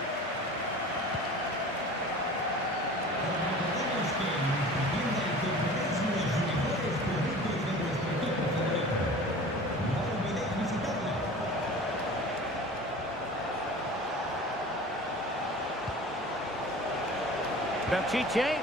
Pichet.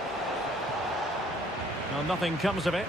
Well, nothing comes of it.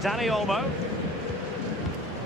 Dani Olmo.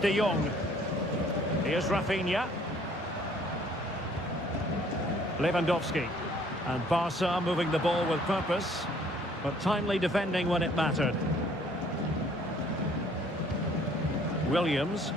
De Jong. Here's Rafinha. Lewandowski. And Barca moving the ball with purpose, but timely defending when it mattered. Williams.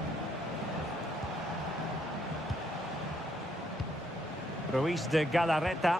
Ruiz de Galarreta.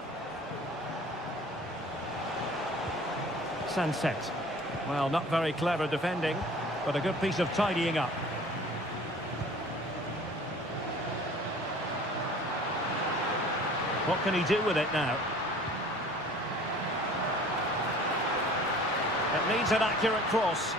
Sunset. Well, not very clever defending, but a good piece of tidying up. What can he do with it now? It needs an accurate cross.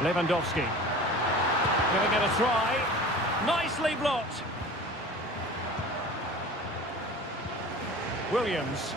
Lewandowski. Gonna get a try. Nicely blocked. Williams.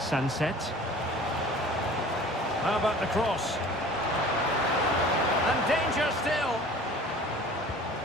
Sunset. How about the cross? And danger still.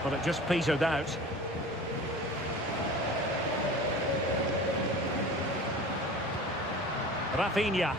But it just petered out. Rafinha.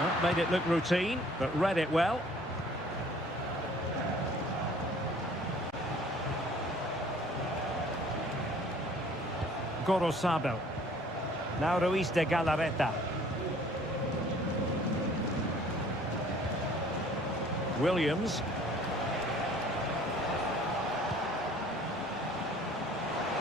Well, made it look routine, but read it well. Gorosabel. Now Ruiz de Galarreta. Williams.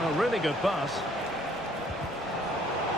Oh, really good pass.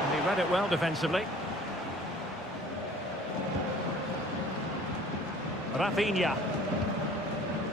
And he read it well defensively. Rafinha.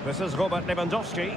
This is Robert Lewandowski.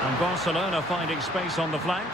And Barcelona finding space on the flank.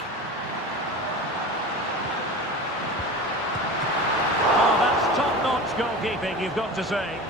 Oh, that's top-notch goalkeeping, you've got to say.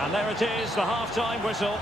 And there it is, the half-time whistle.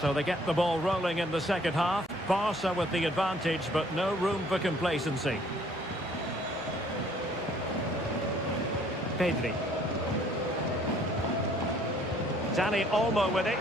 So they get the ball rolling in the second half. Barca with the advantage, but no room for complacency. Pedri. Dani Olmo with it.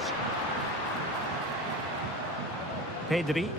Pedri.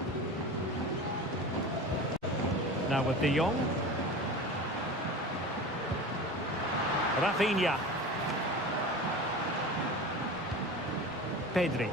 Now with De Jong. Rafinha. Pedri.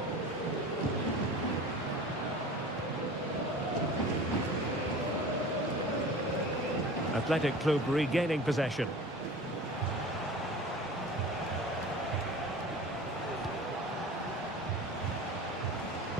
Athletic Club regaining possession.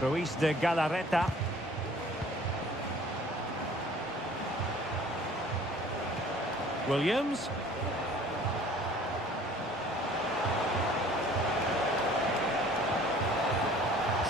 Ruiz de Galarreta. Williams.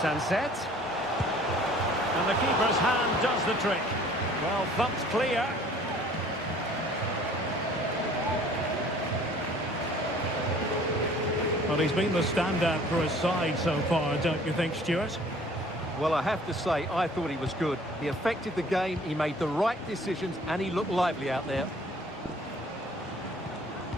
Sunset. And the keeper's hand does the trick. Well, thumped clear. Well, he's been the standout for his side so far, don't you think, Stuart? Well, I have to say, I thought he was good. He affected the game, he made the right decisions, and he looked lively out there.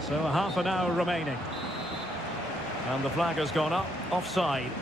So half an hour remaining. And the flag has gone up, offside.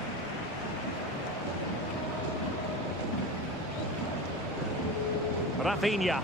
Rafinha.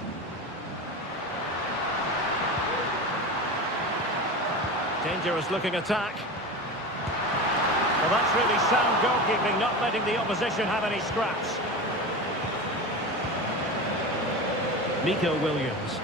Dangerous looking attack. Well, that's really sound goalkeeping, not letting the opposition have any scraps. Nico Williams.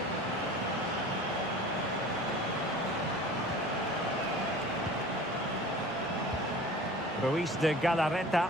Ruiz de Galarreta.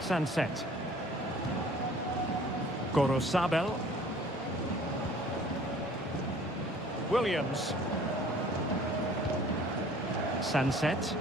Sunset. Gorosabel. Williams. Sunset.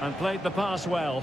And played the pass well.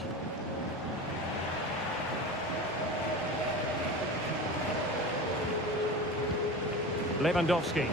Lewandowski.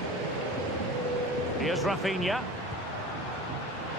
Here's Rafinha.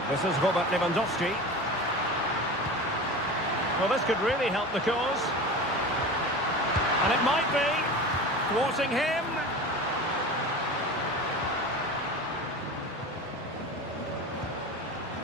This is Robert Lewandowski. Well, this could really help the cause. And it might be. Thwarting him.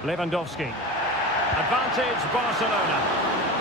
Lewandowski. Advantage Barcelona.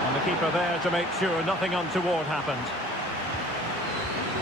And the keeper there to make sure nothing untoward happened.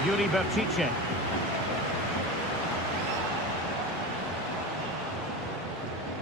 Yuri Berchiche.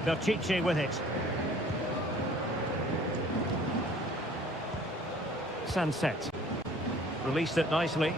Berchiche with it. Sunset. Released it nicely.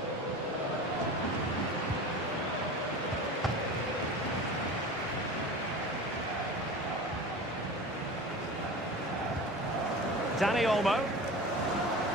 Dani Olmo.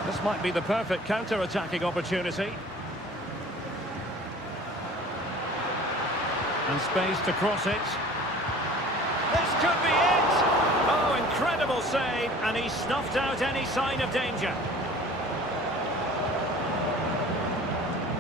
This might be the perfect counter-attacking opportunity. And space to cross it. This could be it! Oh, incredible save, and he snuffed out any sign of danger.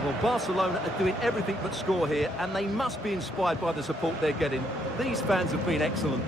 Well, Barcelona are doing everything but score here, and they must be inspired by the support they're getting. These fans have been excellent.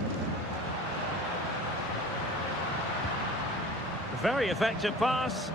Very effective pass.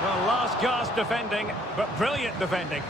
Well, last gasp defending, but brilliant defending.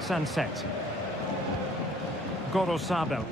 Sunset. Gorosabel.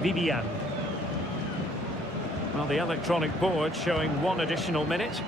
Vivian. Well, the electronic board showing 1 additional minute.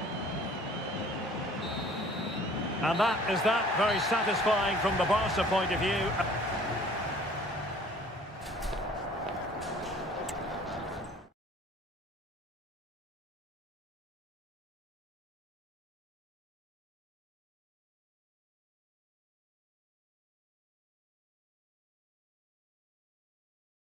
And that is that. Very satisfying from the Barca point of view.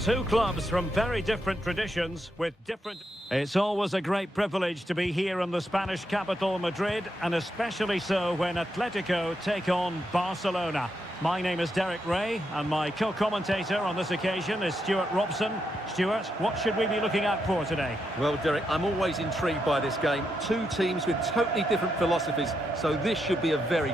Two clubs from very different traditions with different... It's always a great privilege to be here in the Spanish capital, Madrid, and especially so when Atletico take on Barcelona. My name is Derek Ray, and my co-commentator on this occasion is Stuart Robson. Stuart, what should we be looking out for today? Well, Derek, I'm always intrigued by this game. Two teams with totally different philosophies, so this should be a very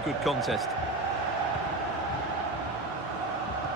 good contest.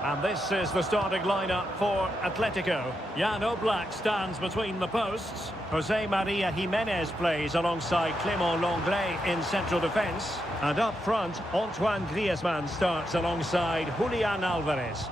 And this is the starting lineup for Atletico. Jan Oblak stands between the posts. Jose Maria Jimenez plays alongside Clément Lenglet in central defence. And up front, Antoine Griezmann starts alongside Julian Alvarez.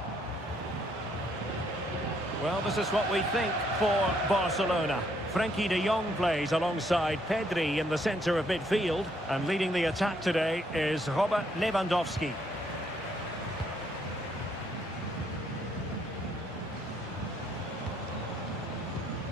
Well, this is what we think for Barcelona. Frenkie de Jong plays alongside Pedri in the centre of midfield. And leading the attack today is Robert Lewandowski.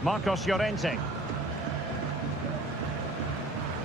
Marcos Llorente.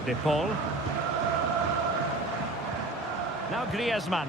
De Paul. Now Griezmann.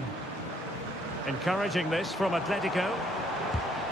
Encouraging this from Atletico.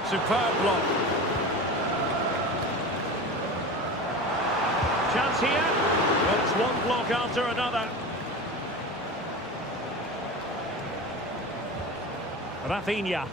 Superb block. Chance here. Well, it's one block after another. Rafinha.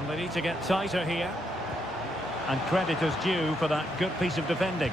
And they need to get tighter here. And credit is due for that good piece of defending.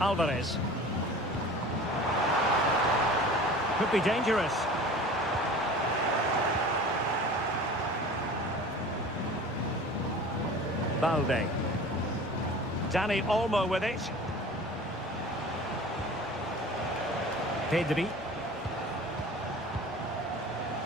Alvarez. Could be dangerous. Balde. Dani Olmo with it. Pedri.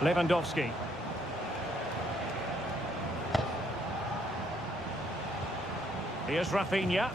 Lewandowski. Here's Rafinha.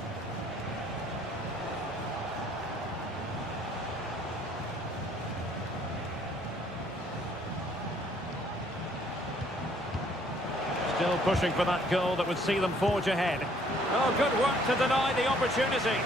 Still pushing for that goal that would see them forge ahead. Oh, good work to deny the opportunity.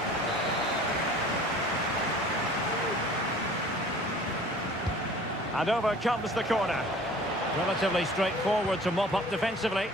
And over comes the corner. Relatively straightforward to mop up defensively.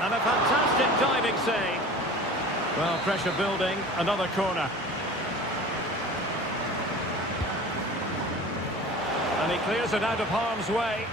And a fantastic diving save. Well, pressure building, another corner. And he clears it out of harm's way.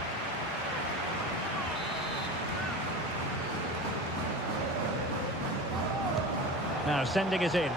Now sending it in.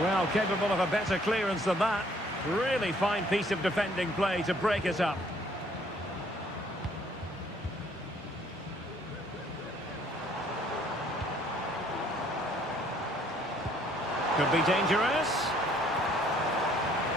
Well, capable of a better clearance than that. Really fine piece of defending play to break it up. Could be dangerous.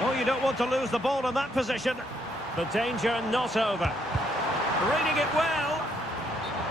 Oh, you don't want to lose the ball in that position. The danger not over. Reading it well.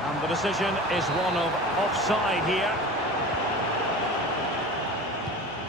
And the decision is one of offside here.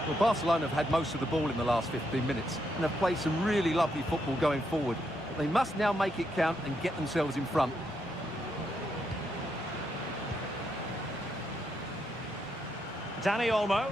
Well, Barcelona have had most of the ball in the last 15 minutes and have played some really lovely football going forward. But they must now make it count and get themselves in front. Dani Olmo.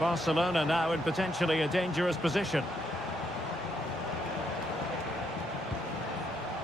Barcelona now in potentially a dangerous position.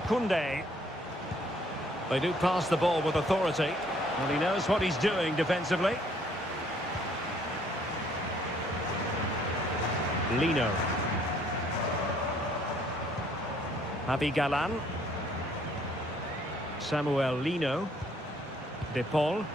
Koundé. They do pass the ball with authority. Well, he knows what he's doing defensively. Lino. Javi Galan. Samuel Lino. De Paul.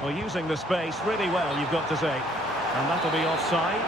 Well, using the space really well, you've got to say. And that'll be offside.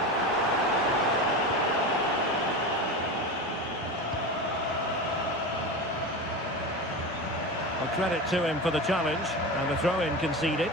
Well, credit to him for the challenge. And the throw-in conceded.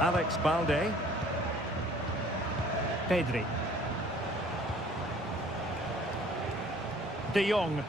Alex Balde. Pedri. De Jong.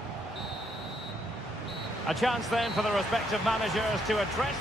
A chance then for the respective managers to address...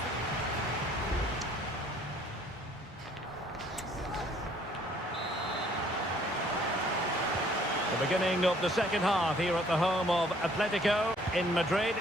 The beginning of the second half here at the home of Atletico in Madrid.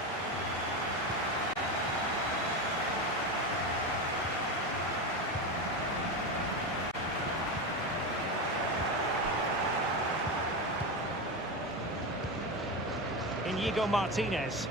Inigo Martinez.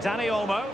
Dani Olmo.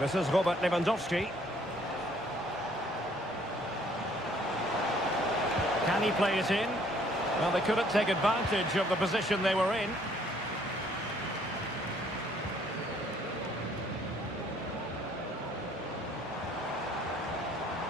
This is Robert Lewandowski. Can he play it in? Well, they couldn't take advantage of the position they were in.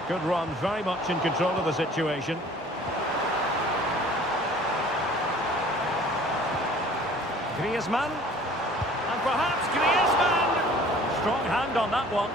Good run, very much in control of the situation. Griezmann. And perhaps Griezmann! Strong hand on that one.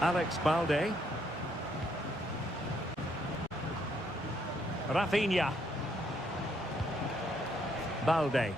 Alex Balde. Rafinha. Balde.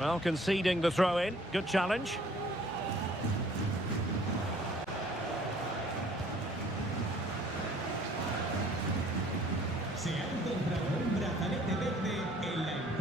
Well, conceding the throw-in. Good challenge.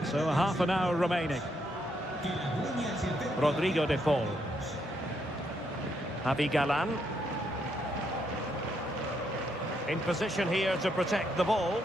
So half an hour remaining. Rodrigo de Paul. Javi Galan. In position here to protect the ball.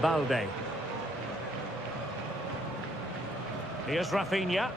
Balde. Here's Rafinha.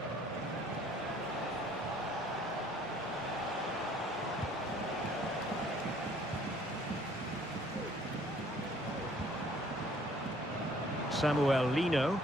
Samuel Lino.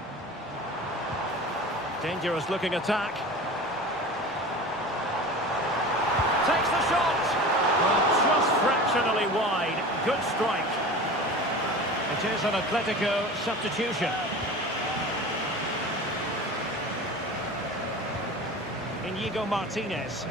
Dangerous looking attack. Takes the shot. Well, just fractionally wide. Good strike. It is an Atletico substitution. Inigo Martinez.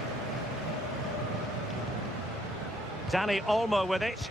Dani Olmo with it.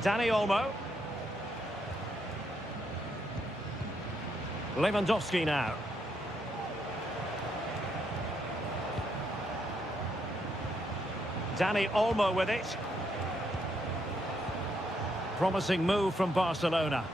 Dani Olmo. Lewandowski now. Dani Olmo with it. Promising move from Barcelona.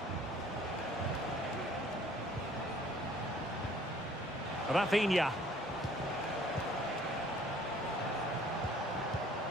Rafinha.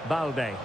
Balde.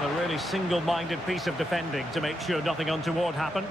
A really single-minded piece of defending to make sure nothing untoward happened.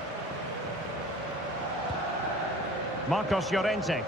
Marcos Llorente.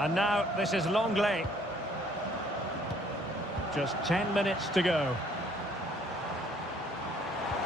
And now this is Longley. Just 10 minutes to go.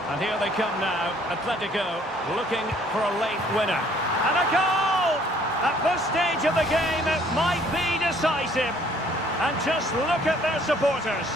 And here they come now, Atletico looking for a late winner. And a goal! At this stage of the game, it might be decisive. And just look at their supporters.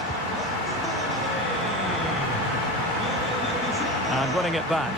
And winning it back.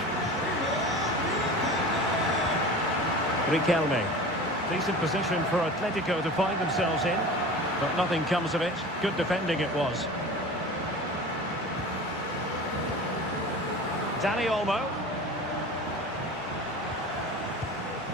Riquelme. Decent position for Atletico to find themselves in, but nothing comes of it. Good defending it was. Dani Olmo.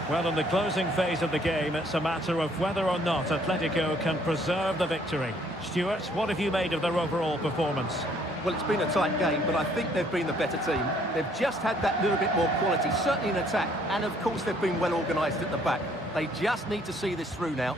Well, in the closing phase of the game, it's a matter of whether or not Atletico can preserve the victory. Stuart, what have you made of their overall performance? Well, it's been a tight game, but I think they've been the better team. They've just had that little bit more quality, certainly in attack, and of course they've been well organised at the back. They just need to see this through now.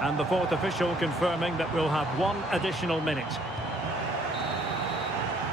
And the fourth official confirming that we'll have one additional minute.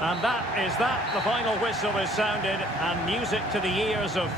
And that. The final whistle is sounded, and music to the ears of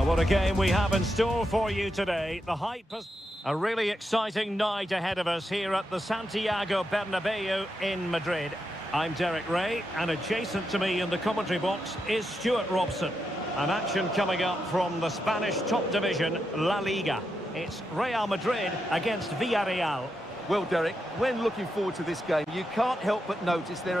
Well, what a game we have in store for you today. The hype has... A really exciting night ahead of us here at the Santiago Bernabeu in Madrid. I'm Derek Ray, and adjacent to me in the commentary box is Stuart Robson. An action coming up from the Spanish top division, La Liga. It's Real Madrid against Villarreal. Well, Derek, when looking forward to this game, you can't help but notice there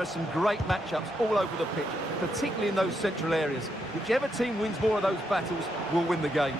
are some great matchups all over the pitch, particularly in those central areas. Whichever team wins more of those battles will win the game.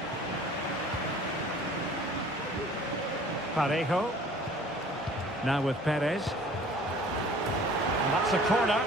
Parejo. Now with Perez. And that's a corner.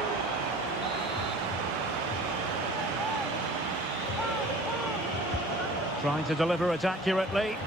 Trying to deliver it accurately.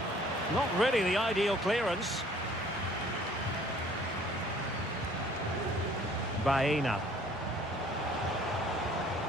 Not really the ideal clearance. Baena.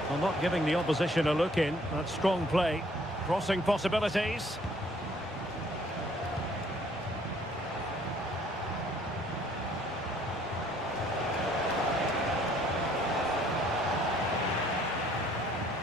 Well, not giving the opposition a look in. That's strong play. Crossing possibilities.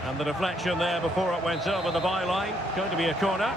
And the deflection there before it went over the byline. Going to be a corner.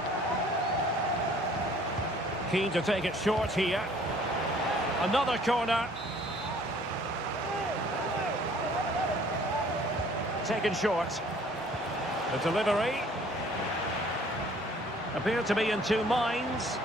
Keen to take it short here. Another corner. Taken short. The delivery. Appear to be in two minds.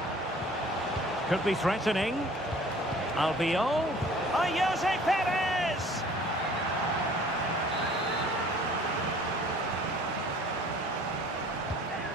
Could be threatening. Albiol. Oh, Jose Perez!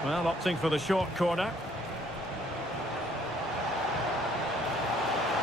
Well, opting for the short corner.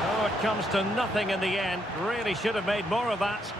Oh, it comes to nothing in the end. Really should have made more of that.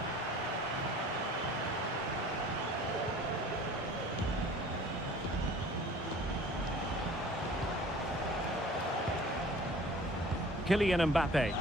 Kylian Mbappe.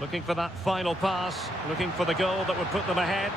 Looking for that final pass, looking for the goal that would put them ahead.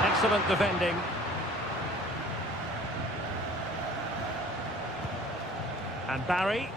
Excellent defending. And Barry.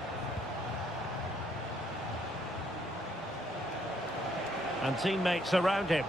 And teammates around him.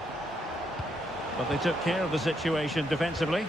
But they took care of the situation defensively.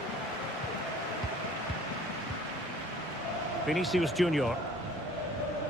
Vinicius Junior.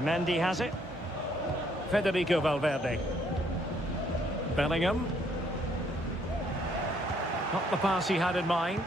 Mendy has it. Federico Valverde. Bellingham. Not the pass he had in mind.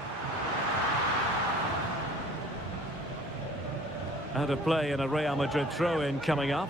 Out of play and a Real Madrid throw-in coming up.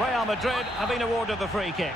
Real Madrid have been awarded the free kick.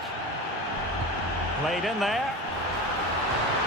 Played in there.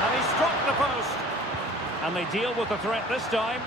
And he struck the post. And they deal with the threat this time.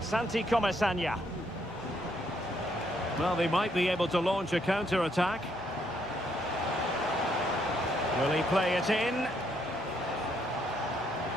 Santi Comesaña. Well, they might be able to launch a counter-attack. Will he play it in?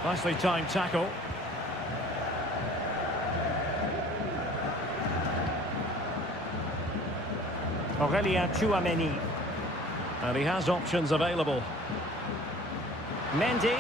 Nicely timed tackle. Aurélien Tchouameni. And he has options available. Mendy.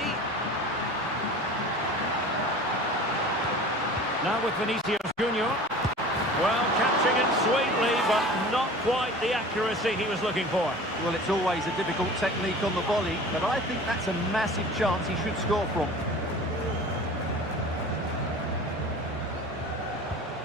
Now with Vinicius Junior. Well, catching it sweetly, but not quite the accuracy he was looking for. Well, it's always a difficult technique on the volley, but I think that's a massive chance he should score from.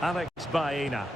Alex Baena.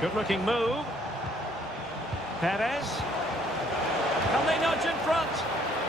Good-looking move. Perez. Can they nudge in front?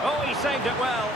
Oh, he saved it well.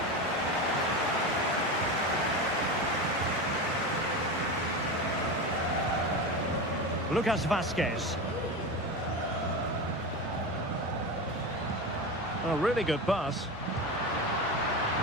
Lucas Vazquez. A really good pass.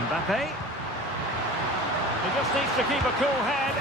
Mbappe. He just needs to keep a cool head.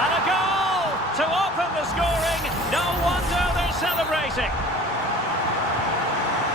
And a goal to open the scoring. No wonder they're celebrating.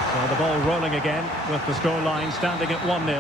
So the ball rolling again with the scoreline standing at 1-0. And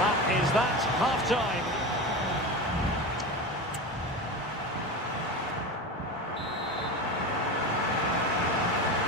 that is that half-time.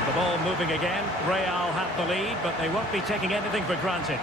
The ball moving again. Real have the lead, but they won't be taking anything for granted.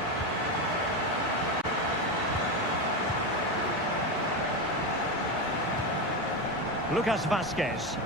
Lucas Vazquez.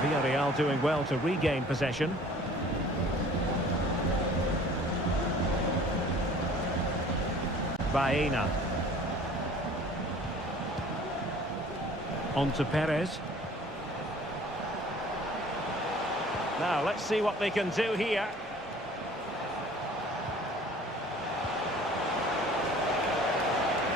Villarreal doing well to regain possession. Baena. On to Perez. Now, let's see what they can do here.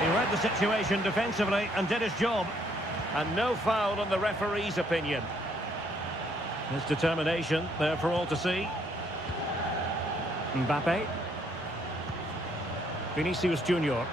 He read the situation defensively and did his job. And no foul in the referee's opinion. His determination there for all to see. Mbappe. Vinicius Junior.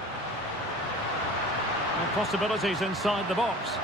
And possibilities inside the box.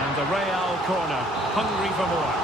And the Real corner, hungry for more.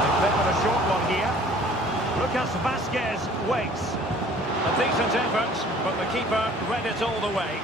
They've been with a short one here. Lucas Vazquez waits. A decent effort, but the keeper read it all the way.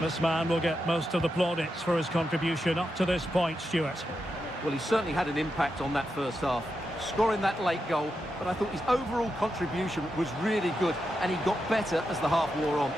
This man will get most of the plaudits for his contribution up to this point, Stuart. Well, he certainly had an impact on that first half, scoring that late goal, but I thought his overall contribution was really good, and he got better as the half wore on.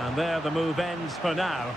And there the move ends for now.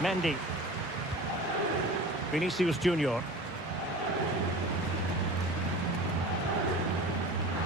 Mendy. Vinicius Junior.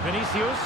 Vinicius.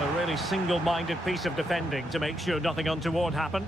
A really single-minded piece of defending to make sure nothing untoward happened.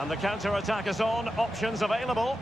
And the counter-attack is on. Options available.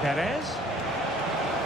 Perez.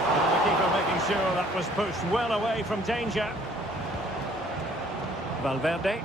And the keeper making sure that was pushed well away from danger. Valverde.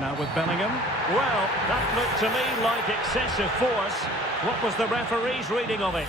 Now with Bellingham. Well, that looked to me like excessive force. What was the referee's reading of it?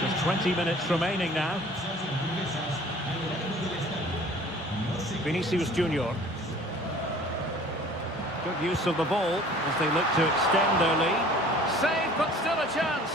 There's 20 minutes remaining now. Vinicius Junior. Good use of the ball as they look to extend their lead. Save, but still a chance.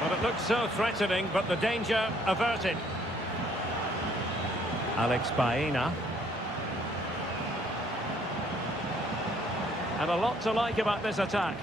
But it looked so threatening, but the danger averted. Alex Baena. And a lot to like about this attack.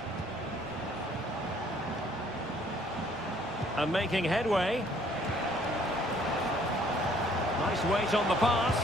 And making headway. Nice weight on the pass.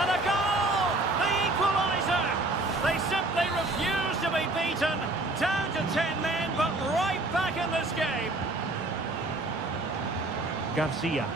And a goal! The equaliser! They simply refuse to be beaten. Down to 10 men, but right back in this game. Garcia.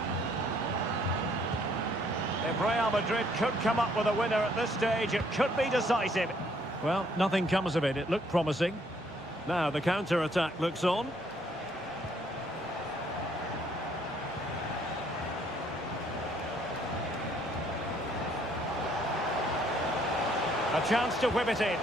If Real Madrid could come up with a winner at this stage, it could be decisive. Well, nothing comes of it. It looked promising. Now the counter-attack looks on. A chance to whip it in.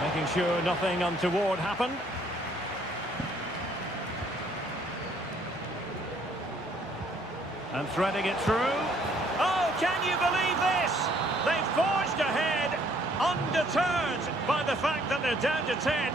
Making sure nothing untoward happened. And threading it through. Oh, can you believe this? They've forged ahead, undeterred by the fact that they're down to 10.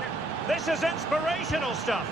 This is inspirational stuff.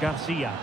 Garcia.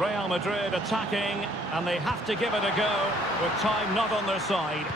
Real Madrid attacking, and they have to give it a go with time not on their side.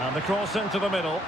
And the cross into the middle.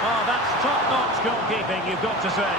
Oh, that's top-notch goalkeeping, you've got to say.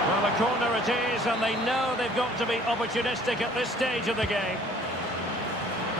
Well, a corner it is, and they know they've got to be opportunistic at this stage of the game.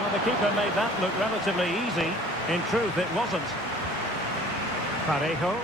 Well, the keeper made that look relatively easy. In truth, it wasn't. Parejo.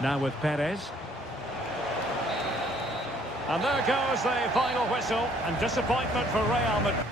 Now with Perez. And there goes the final whistle, and disappointment for Real Madrid.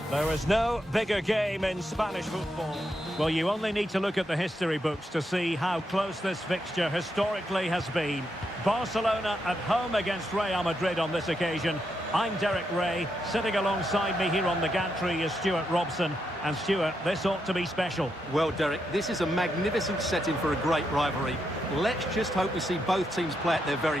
There is no bigger game in Spanish football. Well, you only need to look at the history books to see how close this fixture historically has been. Barcelona at home against Real Madrid on this occasion. I'm Derek Ray. Sitting alongside me here on the gantry is Stuart Robson. And Stuart, this ought to be special. Well, Derek, this is a magnificent setting for a great rivalry. Let's just hope we see both teams play at their very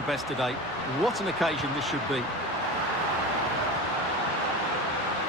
best today. What an occasion this should be.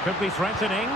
Could be threatening.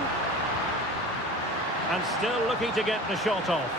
And still looking to get the shot off.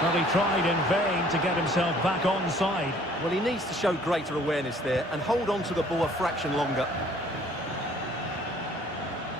Well, he tried in vain to get himself back onside. Well, he needs to show greater awareness there and hold on to the ball a fraction longer.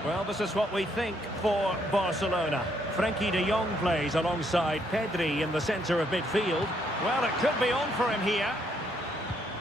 Well, this is what we think for Barcelona. Frenkie de Jong plays alongside Pedri in the centre of midfield. Well, it could be on for him here.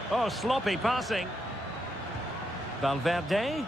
Oh, sloppy passing. Valverde.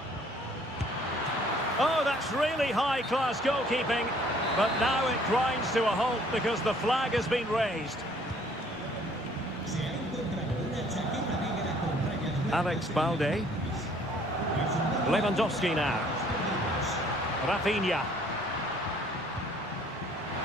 Oh, that's really high-class goalkeeping. But now it grinds to a halt because the flag has been raised. Alex Balde. Lewandowski now. Rafinha.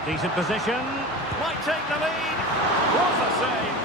Decent position. Might take the lead. What a save.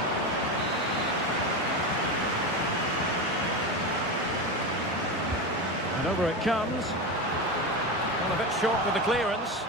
And over it comes. Well, a bit short with the clearance.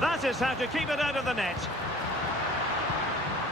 That is how to keep it out of the net.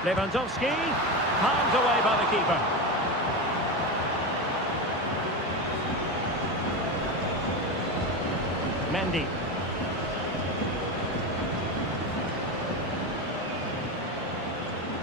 Lewandowski. Palmed away by the keeper. Mendy.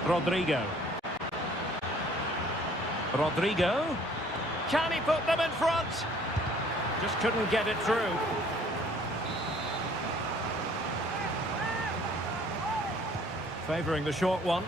Rodrigo. Rodrigo. Can he put them in front? Just couldn't get it through. Favouring the short one.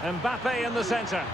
Mbappe in the centre.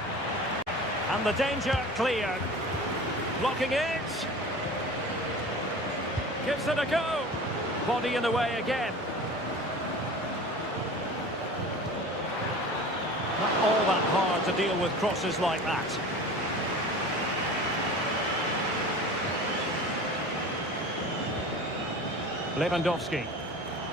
And the danger cleared. Blocking it. Gives it a go. Body in the way again. Not all that hard to deal with crosses like that. Lewandowski.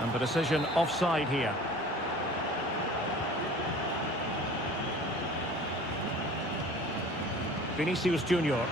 And the decision offside here. Vinicius Junior.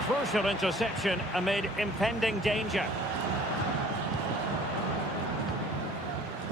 Crucial interception amid impending danger.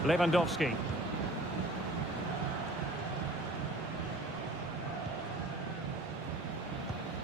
Lewandowski.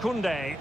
Koundé.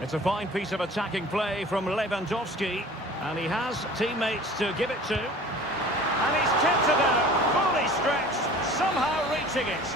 It's a fine piece of attacking play from Lewandowski. And he has teammates to give it to. And he's tipped it out, fully stretched, somehow reaching it.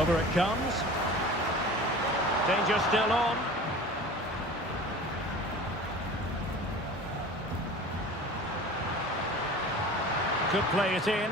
Over it comes. Danger still on. Could play it in.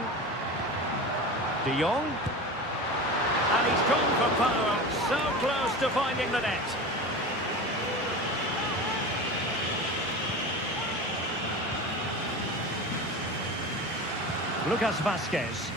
De Jong. And he's gone for power. So close to finding the net. Lucas Vázquez.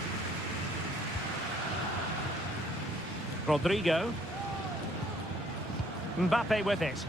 Rodrigo. Mbappe with it.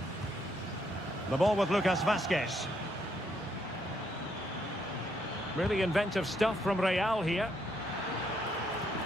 The ball with Lucas Vázquez. Really inventive stuff from Real here.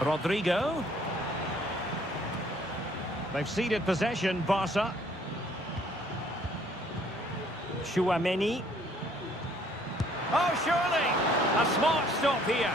Rodrigo. They've ceded possession, Barca. Chouameni. Oh, surely! A smart stop here.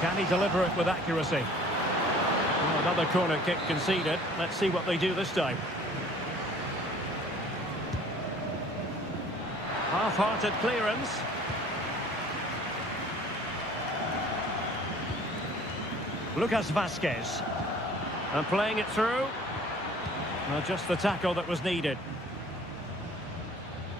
Can he deliver it with accuracy? Well, another corner kick conceded. Let's see what they do this time. Half-hearted clearance. Lucas Vázquez. And playing it through. Well, just the tackle that was needed.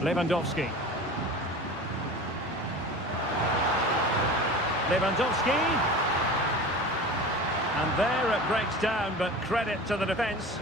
Lewandowski. Lewandowski. And there it breaks down, but credit to the defence.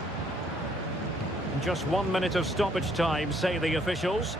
Just 1 minute of stoppage time, say the officials.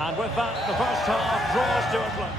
And with that, the first half draws to a close.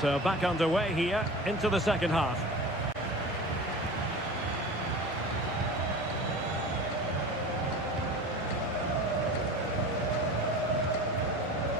So back underway here into the second half.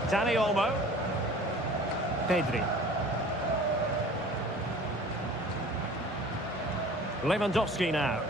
Dani Olmo. Pedri. Lewandowski now.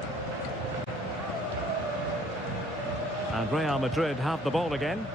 And Real Madrid have the ball again.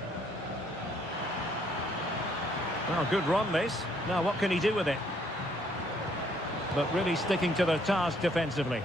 Well, good run this. Now what can he do with it? But really sticking to their task defensively.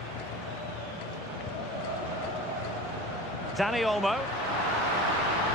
Dani Olmo.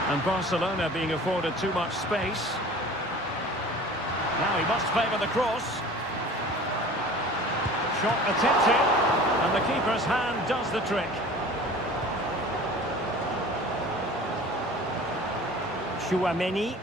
And Barcelona being afforded too much space. Now he must favour the cross. Shot attempted. And the keeper's hand does the trick. Tchouaméni.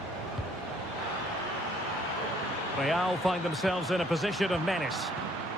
Real find themselves in a position of menace.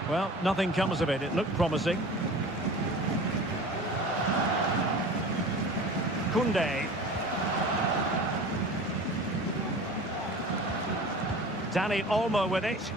Well, nothing comes of it. It looked promising. Koundé. Dani Olmo with it.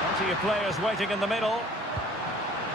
Plenty of players waiting in the middle.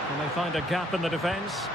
Can they find a gap in the defence?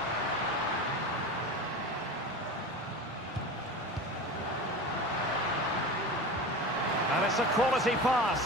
And it's a quality pass.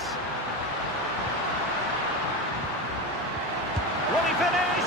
Will he finish?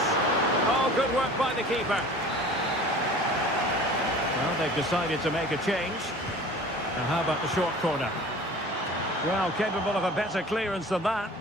Oh, good work by the keeper. Well, they've decided to make a change. Now, how about the short corner? Well, capable of a better clearance than that.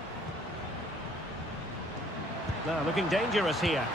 Now, looking dangerous here.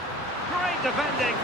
Great defending.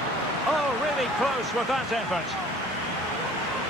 Oh, really close with that effort.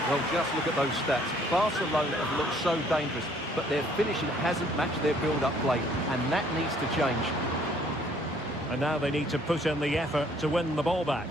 Well, just look at those stats. Barcelona have looked so dangerous, but their finishing hasn't matched their build-up play, and that needs to change. And now they need to put in the effort to win the ball back.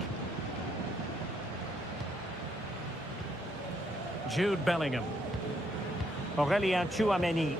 Jude Bellingham. Aurélien Tchouaméni.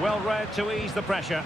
Well read to ease the pressure.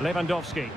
Lewandowski.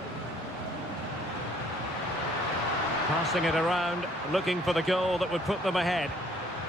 Passing it around, looking for the goal that would put them ahead.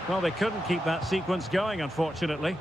Well, they couldn't keep that sequence going, unfortunately.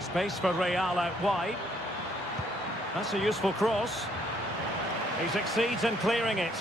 Space for Real out wide. That's a useful cross. He succeeds in clearing it.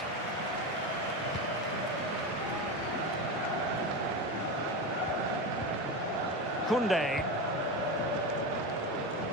Koundé.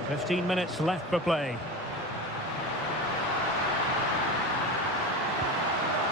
15 minutes left for play.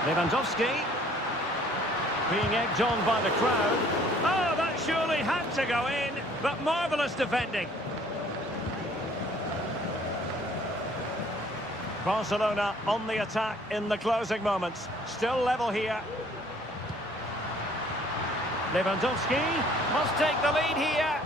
Lewandowski. Being egged on by the crowd. Oh, that surely had to go in, but marvellous defending. Barcelona on the attack in the closing moments. Still level here. Lewandowski must take the lead here.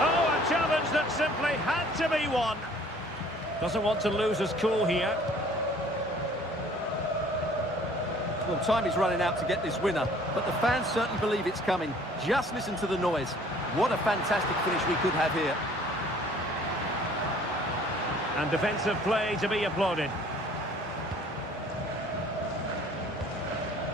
Oh, a challenge that simply had to be won. Doesn't want to lose his cool here. Well, time is running out to get this winner, but the fans certainly believe it's coming. Just listen to the noise. What a fantastic finish we could have here. And defensive play to be applauded.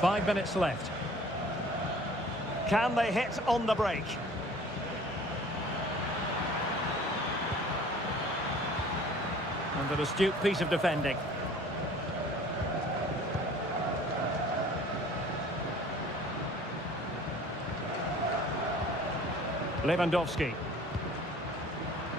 5 minutes left. Can they hit on the break? And an astute piece of defending. Lewandowski.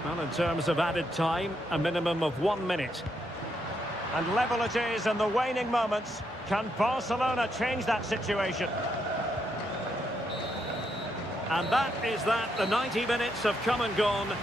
Well, in terms of added time, a minimum of 1 minute. And level it is in the waning moments. Can Barcelona change that situation? And that is that. The 90 minutes have come and gone.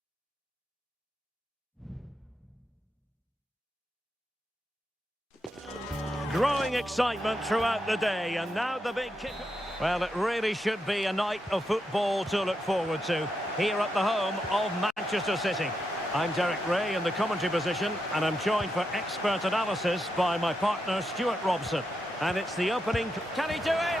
Growing excitement throughout the day, and now the big kick. Well, it really should be a night of football to look forward to here at the home of Manchester City. I'm Derek Ray in the commentary position, and I'm joined for expert analysis by my partner Stuart Robson. And it's the opening. Can he do it?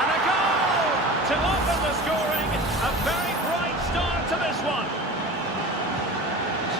And a goal to open the scoring. A very bright start to this one.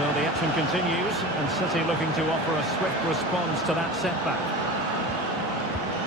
So the action continues, and City looking to offer a swift response to that setback.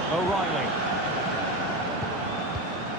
O'Reilly.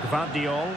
Gvardiol.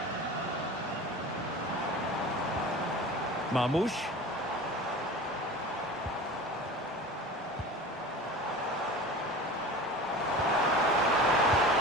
Marmoush.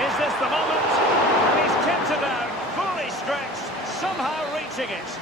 Is this the moment? And he's kept it out, fully stretched, somehow reaching it.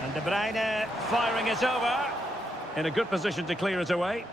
And De Bruyne firing it over. In a good position to clear it away.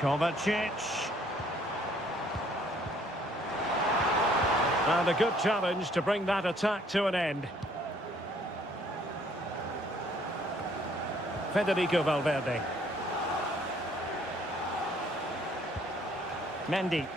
Kovacic. And a good challenge to bring that attack to an end. Federico Valverde. Mendy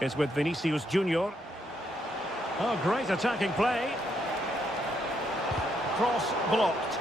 is with Vinicius Junior. Oh, great attacking play. Cross blocked.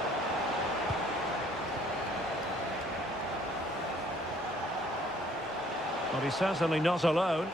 But he's certainly not alone.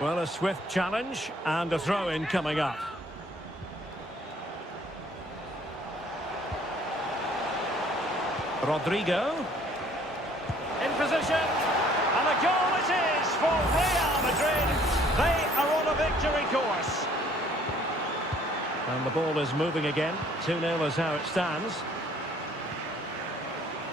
Well, a swift challenge and a throw-in coming up. Rodrigo. In position. And a goal it is for Real Madrid. They are on a victory course. And the ball is moving again. 2-0 is how it stands.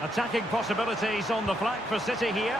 Attacking possibilities on the flank for City here.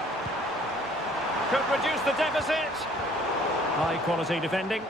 Could reduce the deficit. High quality defending.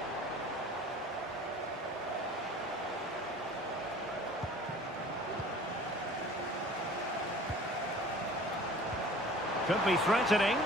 Could be threatening.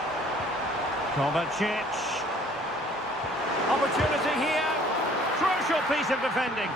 Kovacic. Opportunity here. Crucial piece of defending.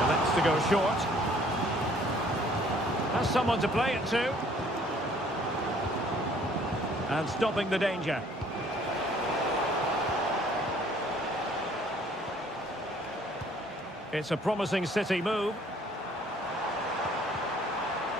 And that's to go short. Has someone to play it to. And stopping the danger. It's a promising City move.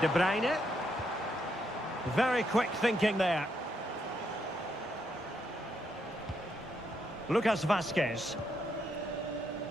De Bruyne. Very quick thinking there. Lucas Vazquez.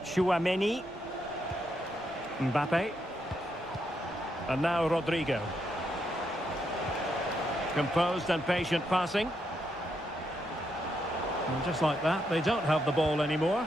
Chouameni. Mbappe. And now Rodrigo. Composed and patient passing. And just like that, they don't have the ball anymore.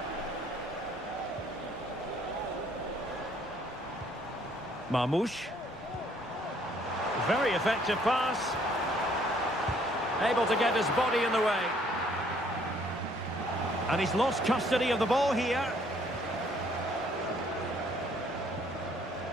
Marmoush. Very effective pass. Able to get his body in the way. And he's lost custody of the ball here.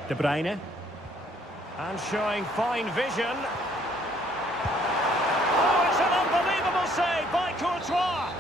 De Bruyne. And showing fine vision. Oh, it's an unbelievable save by Courtois.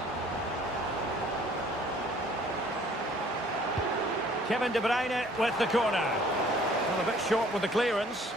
Kevin De Bruyne with the corner. Well, a bit short with the clearance.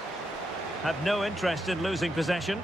Had no interest in losing possession.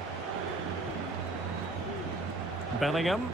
Bellingham.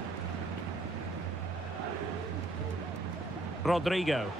Rodrigo.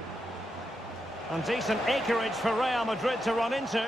And decent acreage for Real Madrid to run into.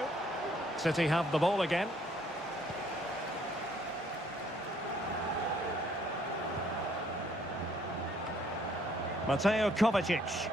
City have the ball again. Mateo Kovacic.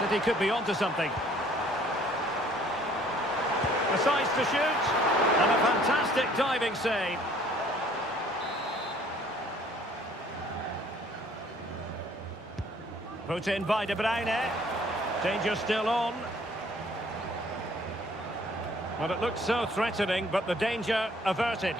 City could be onto something. Decides to shoot. And a fantastic diving save. Put in by De Bruyne. Danger still on. Well, it looked so threatening, but the danger averted.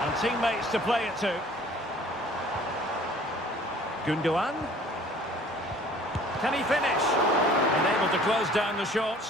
And teammates to play it to. Gundogan. Can he finish? And able to close down the shot.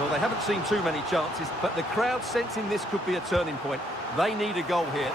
Well, they haven't seen too many chances, but the crowd sensing this could be a turning point. They need a goal here.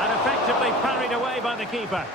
And effectively parried away by the keeper.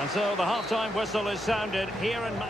And so the half-time whistle is sounded here in...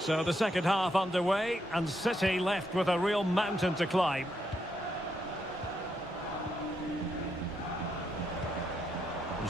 So the second half underway, and City left with a real mountain to climb.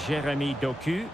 Jeremy Doku.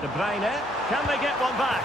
De Bruyne, can they get one back?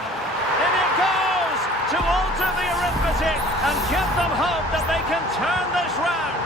In it goes to alter the arithmetic and give them hope that they can turn this round.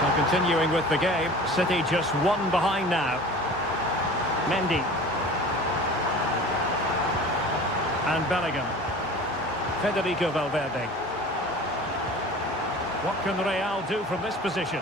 So continuing with the game, City just one behind now. Mendy. And Bellingham. Federico Valverde. What can Real do from this position?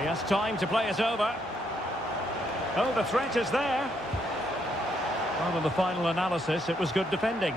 He has time to play it over. Oh, the threat is there. Well, in the final analysis, it was good defending.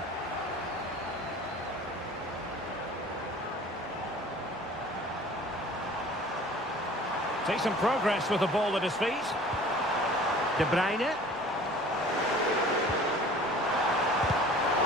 Decent progress with the ball at his feet. De Bruyne.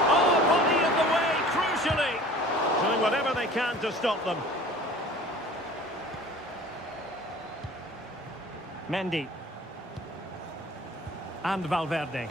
Oh, body in the way, crucially. Doing whatever they can to stop them. Mendy. And Valverde.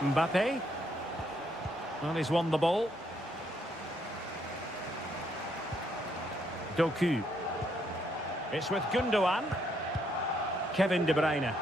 Mbappe. Well, he's won the ball. Doku. It's with Gundogan. Kevin De Bruyne.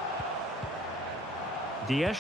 Dias.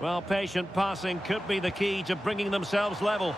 Well, patient passing could be the key to bringing themselves level.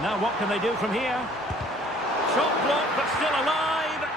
Now what can they do from here? Shot blocked, but still alive.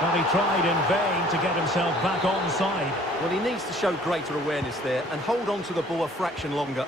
Well, he tried in vain to get himself back on side. Well, he needs to show greater awareness there and hold on to the ball a fraction longer.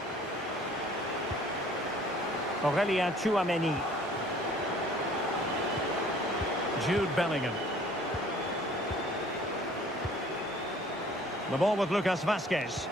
Aurelien Tchouameni. Jude Bellingham. The ball with Lucas Vazquez.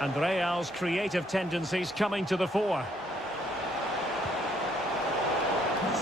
And Real's creative tendencies coming to the fore.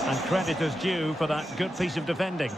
And credit is due for that good piece of defending.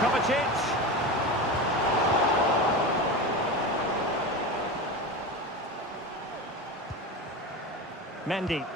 Kovacic. Mendy.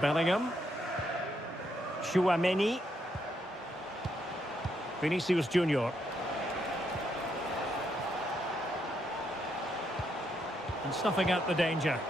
Bellingham. Tchouameni. Vinicius Junior. And snuffing out the danger.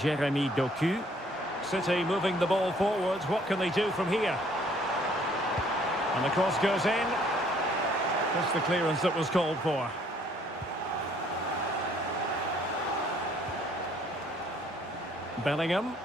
Jeremy Doku. City moving the ball forwards. What can they do from here? And the cross goes in. Just the clearance that was called for. Bellingham.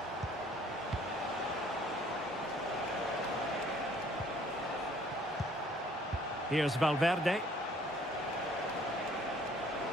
Here's Valverde.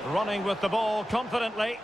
Running with the ball confidently.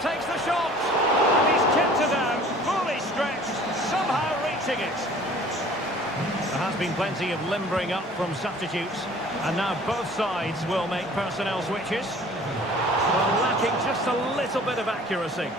Takes the shot. And he's kept it out. Fully stretched. Somehow reaching it. There has been plenty of limbering up from substitutes. And now both sides will make personnel switches. Well, lacking just a little bit of accuracy.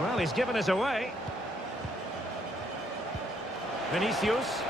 Well, he's given us away. Vinicius.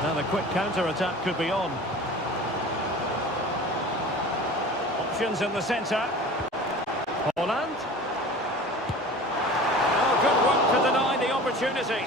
Now the quick counter-attack could be on. Options in the centre. Holland. Oh, good work to deny the opportunity.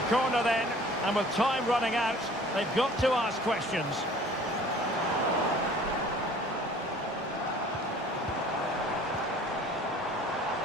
A corner then, and with time running out, they've got to ask questions.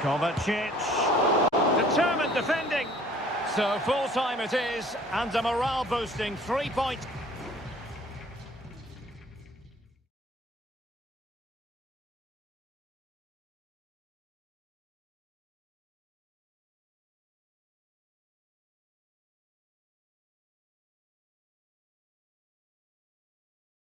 Kovacic. Determined defending. So full time it is, and a morale boosting 3 points.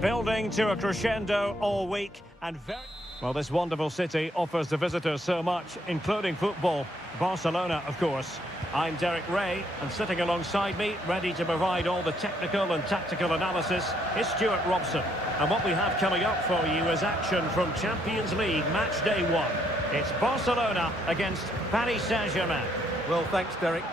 Building to a crescendo all week and very... Well, this wonderful city offers the visitors so much, including football. Barcelona, of course. I'm Derek Ray, and sitting alongside me, ready to provide all the technical and tactical analysis, is Stuart Robson. And what we have coming up for you is action from Champions League match day 1. It's Barcelona against Paris Saint-Germain. Well, thanks, Derek.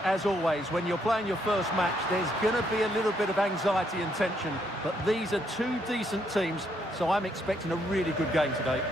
As always, when you're playing your first match, there's going to be a little bit of anxiety and tension. But these are two decent teams, so I'm expecting a really good game today.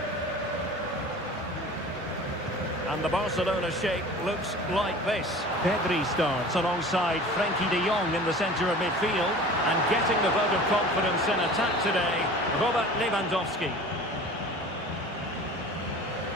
And the Barcelona shape looks like this. Pedri starts alongside Frenkie de Jong in the centre of midfield. And getting the vote of confidence in attack today, Robert Lewandowski.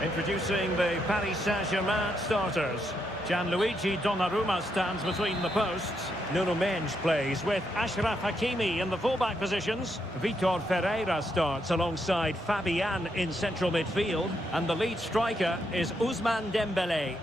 Introducing the Paris Saint-Germain starters. Gianluigi Donnarumma stands between the posts. Nuno Mendes plays with Achraf Hakimi in the fullback positions. Vitor Ferreira starts alongside Fabian in central midfield. And the lead striker is Ousmane Dembélé.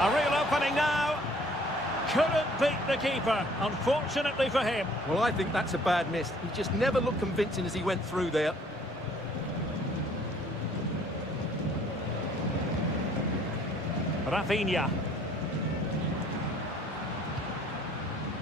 A real opening now. Couldn't beat the keeper, unfortunately for him. Well, I think that's a bad miss. He just never looked convincing as he went through there. Rafinha.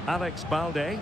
Alex Balde.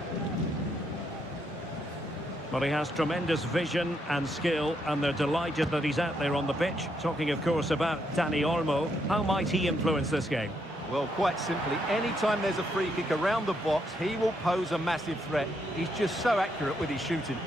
Well, he has tremendous vision and skill, and they're delighted that he's out there on the pitch. Talking, of course, about Dani Olmo. How might he influence this game? Well, quite simply, anytime there's a free kick around the box, he will pose a massive threat. He's just so accurate with his shooting.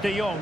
De Jong.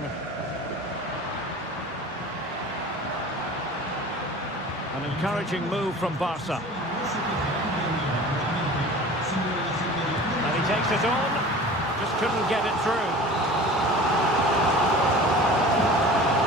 An encouraging move from Barca. And he takes it on, just couldn't get it through.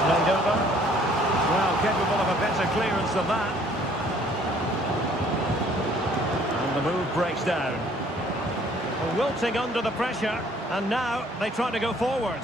Played over. Well, capable of a better clearance than that. And the move breaks down. Wilting under the pressure, and now they try to go forward.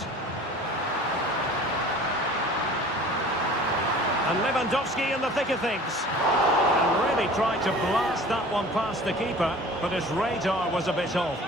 And Lewandowski in the thick of things. And really tried to blast that one past the keeper, but his radar was a bit off.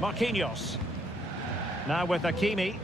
Marquinhos. Now with Hakimi.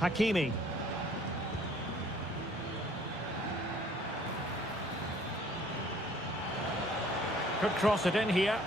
Hakimi. Could cross it in here.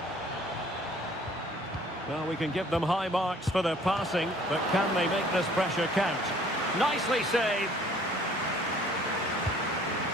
Well, we can give them high marks for their passing, but can they make this pressure count? Nicely saved.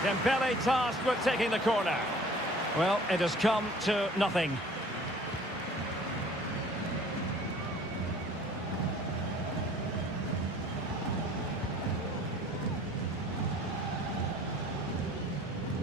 Dembele tasked with taking the corner. Well, it has come to nothing.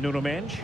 Nuno Mendes.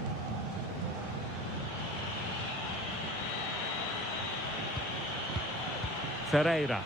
Ferreira.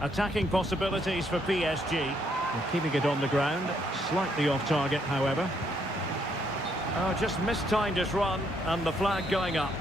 Attacking possibilities for PSG. They're keeping it on the ground. Slightly off target, however. Oh, just mistimed his run, and the flag going up.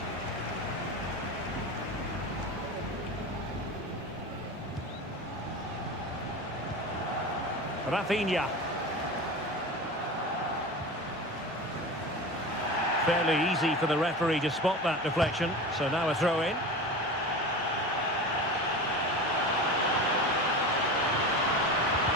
Rafinha. Fairly easy for the referee to spot that deflection, so now a throw-in.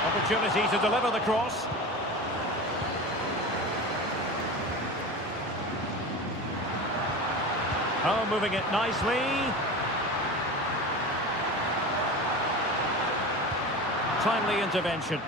Opportunity to deliver the cross. Oh, moving it nicely. Timely intervention.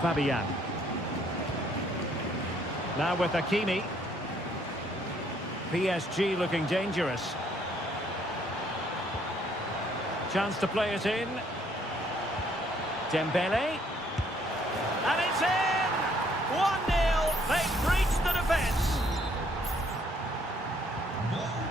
Fabian. Now with Hakimi. PSG looking dangerous. Chance to play it in. Dembele. And it's in! 1-0. They've breached the defence.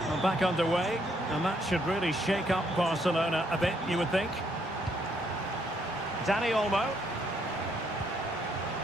Well, back underway. And that should really shake up Barcelona a bit, you would think. Dani Olmo.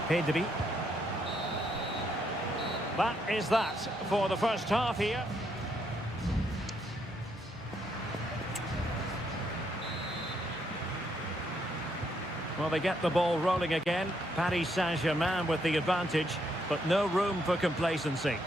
Pedri. That is that for the first half here. Well, they get the ball rolling again. Paris Saint-Germain with the advantage, but no room for complacency.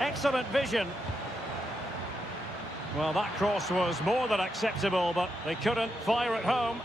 Excellent vision. Well, that cross was more than acceptable, but they couldn't fire it home.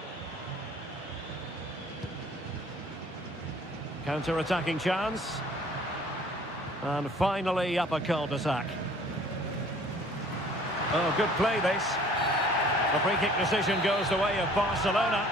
Counter-attacking chance. And finally up a cul-de-sac. Oh, good play this. The free-kick decision goes the way of Barcelona.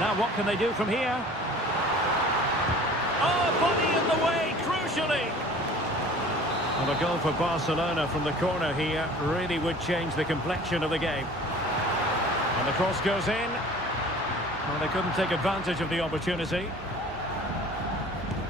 Now what can they do from here? Oh, body in the way, crucially. And a goal for Barcelona from the corner here really would change the complexion of the game. And the cross goes in. Well, they couldn't take advantage of the opportunity.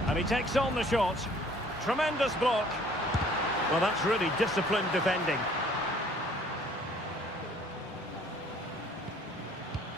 And he takes on the shot. Tremendous block. Well, that's really disciplined defending.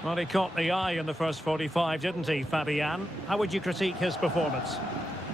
Well, he caught the eye in the first 45, didn't he, Fabian? How would you critique his performance?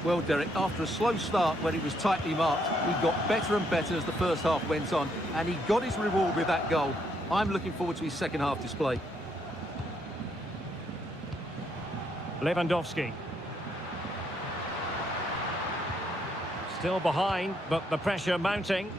Well, Derek, after a slow start when he was tightly marked, he got better and better as the first half went on, and he got his reward with that goal. I'm looking forward to his second half display. Lewandowski. Still behind, but the pressure mounting.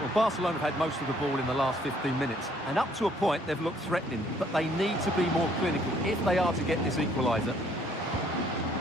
Well, Barcelona have had most of the ball in the last 15 minutes, and up to a point they've looked threatening, but they need to be more clinical if they are to get this equaliser.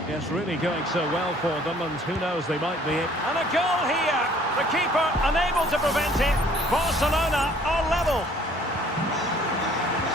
Yes, really going so well for them, and who knows, they might be it. And a goal here! The keeper unable to prevent it. Barcelona are level.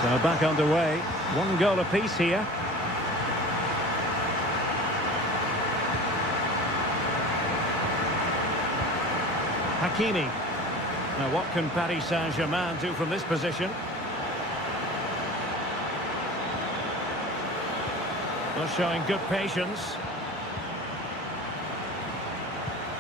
So back underway. One goal apiece here. Hakimi. Now what can Paris Saint-Germain do from this position? Well, showing good patience.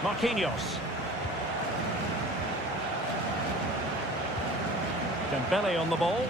Marquinhos. Dembele on the ball.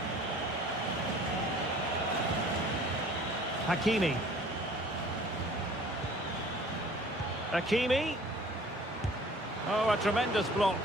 Hakimi. Hakimi. Oh, a tremendous block.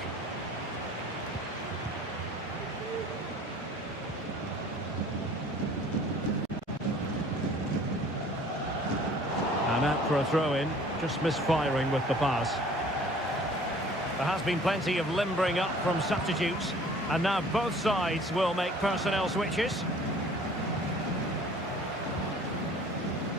And out for a throw-in, just misfiring with the pass. There has been plenty of limbering up from substitutes. And now both sides will make personnel switches.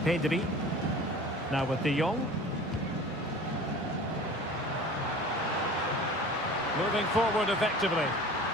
Pedri. Now with De Jong. Moving forward effectively.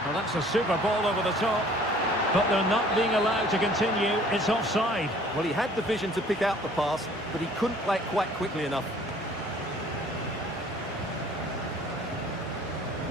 Well, that's a super ball over the top. But they're not being allowed to continue. It's offside. Well, he had the vision to pick out the pass, but he couldn't play it quite quickly enough.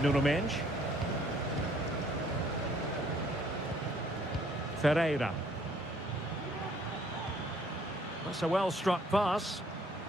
Nuno Mendes. Ferreira. That's a well-struck pass.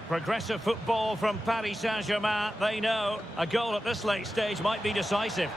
Progressive football from Paris Saint-Germain. They know a goal at this late stage might be decisive.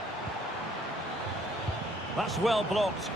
That's well blocked.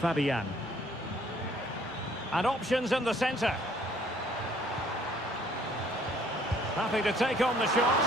Fabian. And options in the centre. Happy to take on the shot.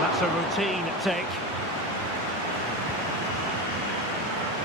That's a routine take.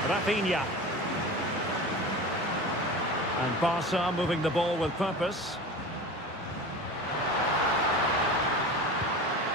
Rafinha. And Barca moving the ball with purpose.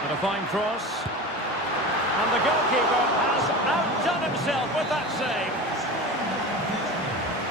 And a fine cross. And the goalkeeper has outdone himself with that save.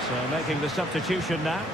So making the substitution now.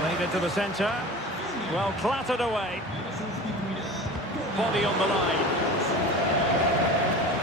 Played into the centre. Well clattered away. Body on the line.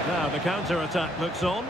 Now the counter-attack looks on.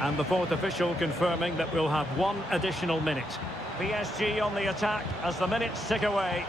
And the fourth official confirming that we'll have one additional minute. PSG on the attack as the minutes tick away.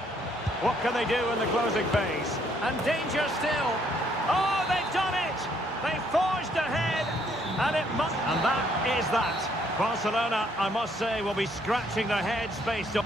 What can they do in the closing phase? And danger still. Oh, they've done it! They forged ahead. And that is that. Barcelona, I must say, will be scratching their heads based on...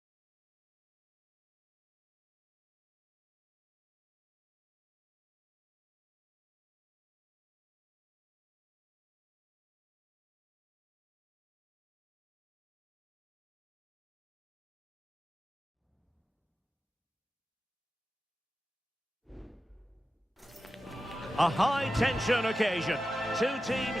A high-tension occasion. Two teams...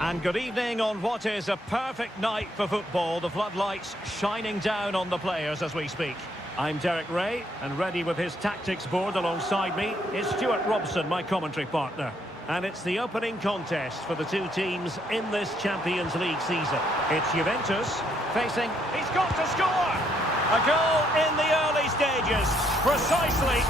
And good evening on what is a perfect night for football. The floodlights shining down on the players as we speak. I'm Derek Ray, and ready with his tactics board alongside me is Stuart Robson, my commentary partner. And it's the opening contest for the two teams in this Champions League season. It's Juventus facing... He's got to score! A goal in the early stages. Precisely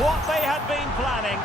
what they had been planning.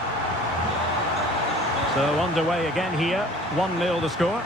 So underway again here, 1-0 the score.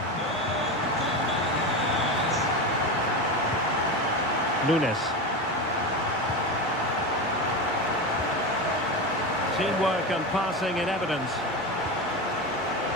Nunes. Teamwork and passing in evidence.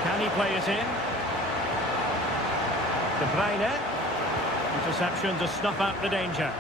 Can he play it in? De Bruyne. Interception to snuff out the danger.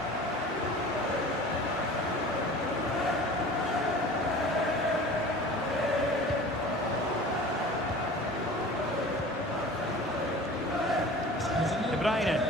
Bruyne.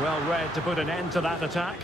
Well read to put an end to that attack.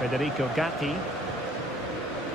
Federico Gatti.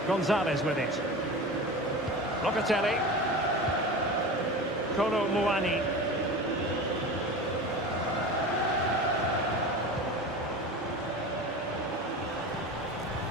Gonzalez with it. Locatelli. Kolo Muani.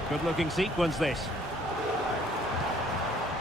Good-looking sequence, this.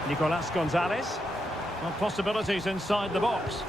Nicolas Gonzalez. Well, possibilities inside the box.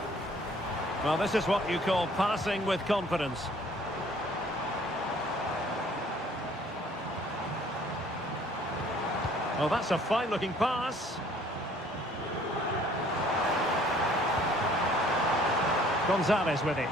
Well, this is what you call passing with confidence. Well, that's a fine-looking pass. Gonzalez with it.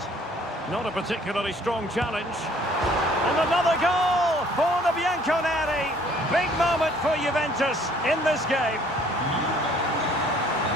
Not a particularly strong challenge. And another goal for the Bianconeri. Big moment for Juventus in this game.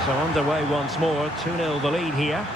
So underway once more, 2-0 the lead here.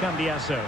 Cambiasso.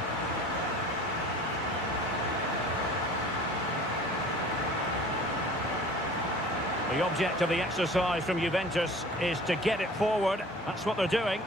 The object of the exercise from Juventus is to get it forward. That's what they're doing.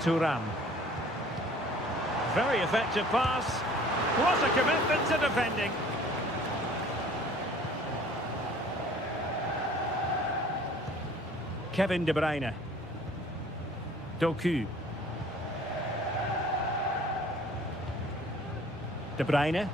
Thuram. Very effective pass. What a commitment to defending. Kevin De Bruyne. Doku. De Bruyne.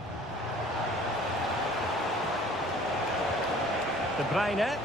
De Bruyne.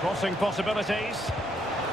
Crossing possibilities.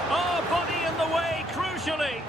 Oh, body in the way, crucially.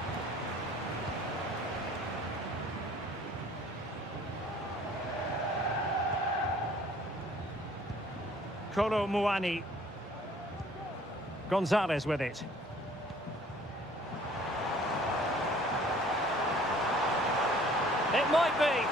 Kolo Muani. Gonzalez with it. It might be.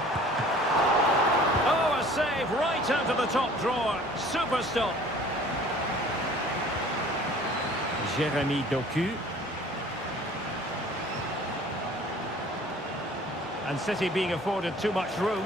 Oh, a save right out of the top drawer. Super stop. Jeremy Doku. And City being afforded too much room.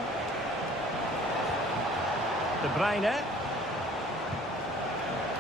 De Bruyne.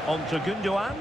On to Gundogan.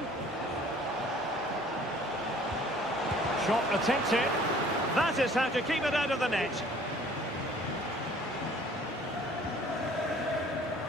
Shot attempted. That is how to keep it out of the net.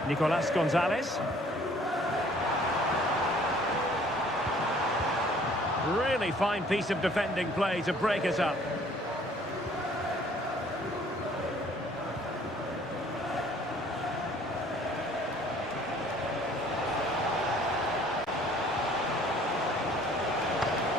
Nicolas Gonzalez. Really fine piece of defending play to break us up.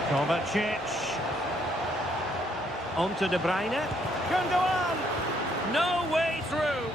Kovacic. On to De Bruyne. Gundogan! No way through.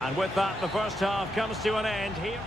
And with that, the first half comes to an end here.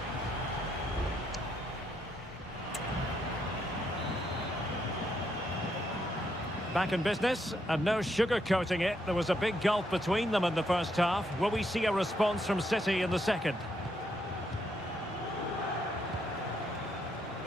Back in business, and no sugarcoating it. There was a big gulf between them in the first half. Will we see a response from City in the second?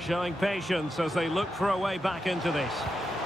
Showing patience as they look for a way back into this.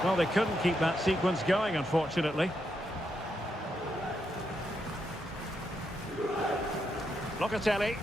Well, they couldn't keep that sequence going, unfortunately. Locatelli.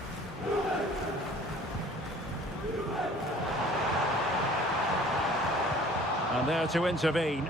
And there to intervene.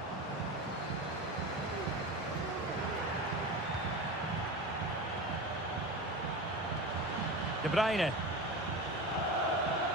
De Bruyne.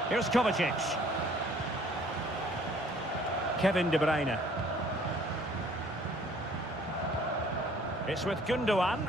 Here's Kovacic. Kevin De Bruyne. It's with Gundogan.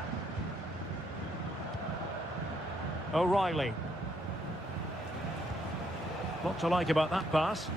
O'Reilly. What to like about that pass?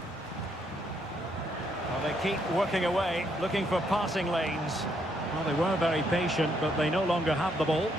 Well, they keep working away, looking for passing lanes. Well, they were very patient, but they no longer have the ball.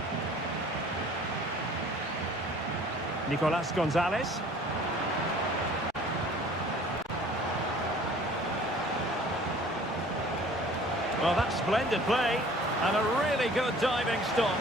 Nicolas Gonzalez. Well, that's splendid play, and a really good diving stop.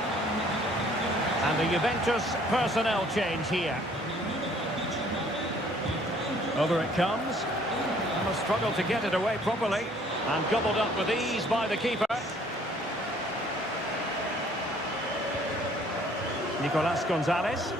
And the Juventus personnel change here. Over it comes. And a struggle to get it away properly. And gobbled up with ease by the keeper. Nicolas Gonzalez.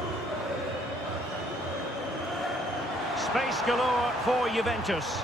Space galore for Juventus.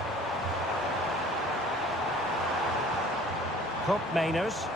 Cup Mainers.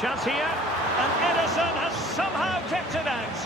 Chance here. And Ederson has somehow kept it out.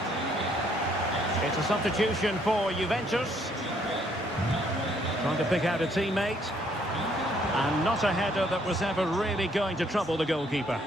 It's a substitution for Juventus. Trying to pick out a teammate. And not a header that was ever really going to trouble the goalkeeper.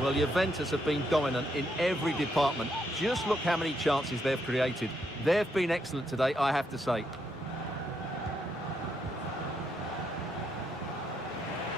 Well, Juventus have been dominant in every department. Just look how many chances they've created. They've been excellent today, I have to say.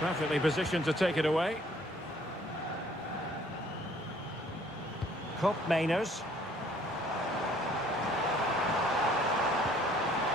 Perfectly positioned to take it away. Cup Mainers.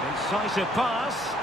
Incisive pass.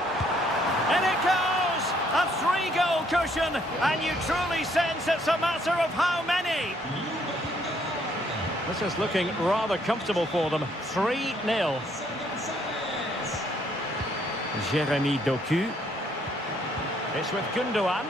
And it goes! A 3-goal cushion, and you truly sense it's a matter of how many. This is looking rather comfortable for them. 3-0. Jeremy Doku. It's with Gundogan.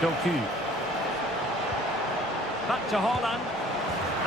Doku. Back to Holland.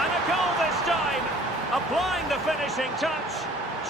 And a goal this time. Applying the finishing touch.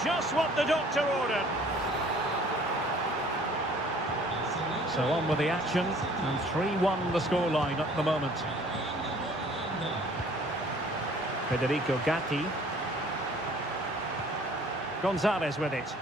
Just what the doctor ordered. So on with the action. And 3-1 the scoreline at the moment. Federico Gatti. Gonzalez with it.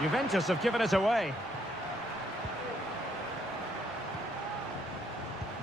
Juventus have given it away.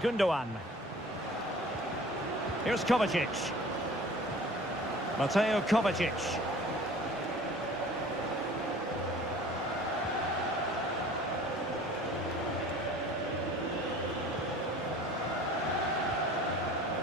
Gundogan. Here's Kovacic. Mateo Kovacic.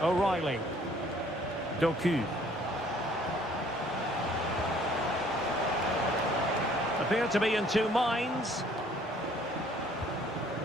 O'Reilly. Doku. Appeared to be in two minds.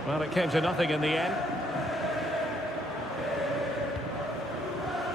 Well, it came to nothing in the end.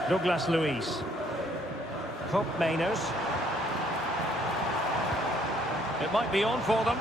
Douglas Luiz. Cup Mainers. It might be on for them.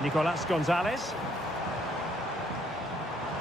Nicolas Gonzalez.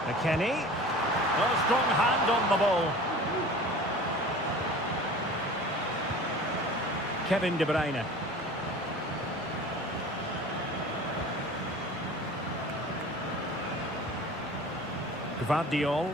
McKennie. Oh, strong hand on the ball. Kevin De Bruyne. Gvardiol.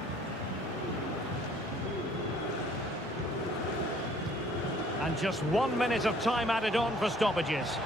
And just 1 minute of time added on for stoppages.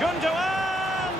Gundogan!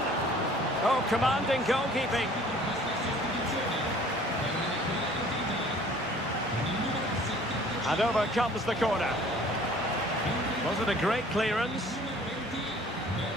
Oh, commanding goalkeeping. And over comes the corner. Was it a great clearance?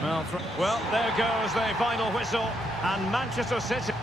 Well, there goes the final whistle. And Manchester City...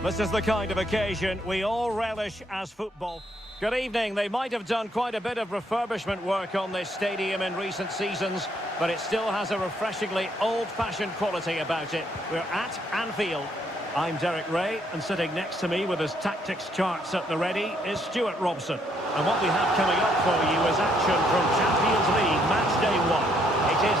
This is the kind of occasion we all relish as football. Good evening. They might have done quite a bit of refurbishment work on this stadium in recent seasons, but it still has a refreshingly old-fashioned quality about it. We're at Anfield. I'm Derek Ray, and sitting next to me with his tactics charts at the ready is Stuart Robson. And what we have coming up for you is action from Champions League match day 1. It is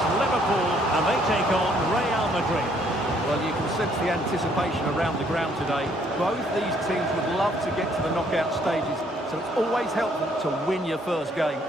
Liverpool, and they take on Real Madrid. Well, you can sense the anticipation around the ground today. Both these teams would love to get to the knockout stages, so it's always helpful to win your first game.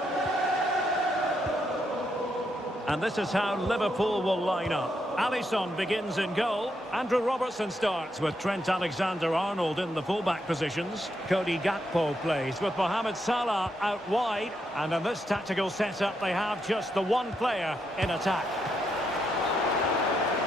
And this is how Liverpool will line up. Alisson begins in goal. Andrew Robertson starts with Trent Alexander-Arnold in the fullback positions. Cody Gakpo plays with Mohamed Salah out wide. And in this tactical setup, they have just the one player in attack.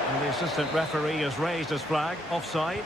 And the assistant referee has raised his flag, offside.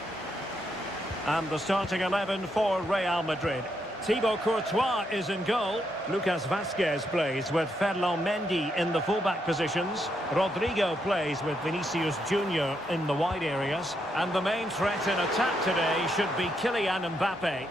And the starting 11 for Real Madrid. Thibaut Courtois is in goal. Lucas Vazquez plays with Ferland Mendy in the fullback positions. Rodrigo plays with Vinicius Junior in the wide areas. And the main threat in attack today should be Kylian Mbappe.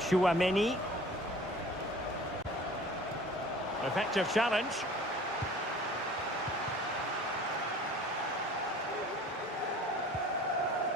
Chouameni. Effective challenge.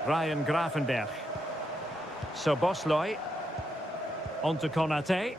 Ryan Gravenberch. Szoboszlai. On to Konate.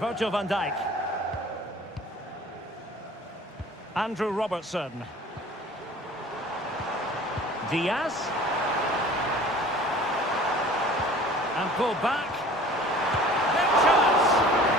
Virgil van Dijk. Andrew Robertson. Diaz. And pulled back. Big chance!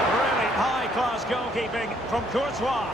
Really high-class goalkeeping from Courtois.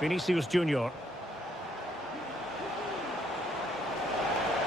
Vinicius Junior.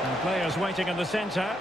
And players waiting in the centre.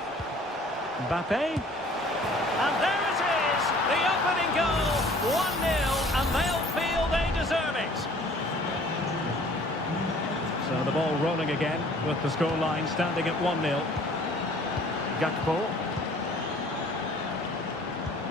Mbappe. And there it is! The opening goal! 1-0, and they'll feel they deserve it. So the ball rolling again with the scoreline standing at 1-0. Gakpo.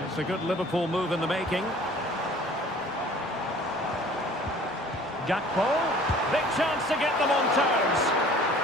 It's a good Liverpool move in the making. Gakpo, big chance to get them on toes,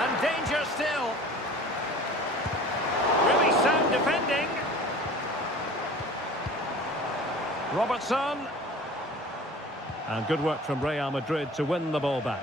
and danger still. Really sound defending. Robertson. And good work from Real Madrid to win the ball back.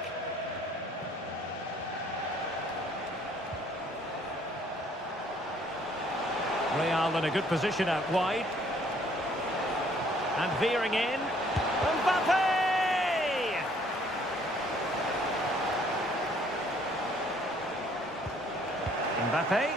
Real in a good position out wide. And veering in. Mbappe! Mbappe,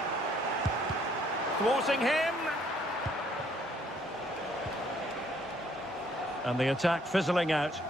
thwarting him. And the attack fizzling out. So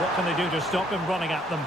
what can they do to stop him running at them?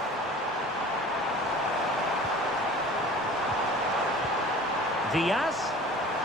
Diaz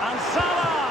and Salah.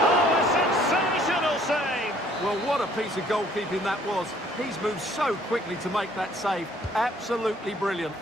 Oh, a sensational save. Well, what a piece of goalkeeping that was. He's moved so quickly to make that save. Absolutely brilliant.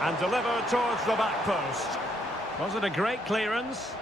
And delivered towards the back post. Was it a great clearance?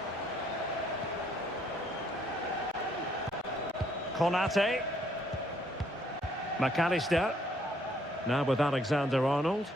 Konate. McAllister. Now with Alexander-Arnold.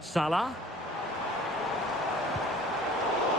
Salah.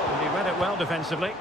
And he read it well defensively.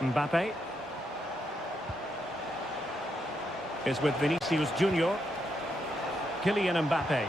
Mbappe is with Vinicius Junior. Kylian Mbappe.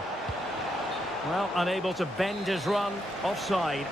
Well, unable to bend his run. Offside.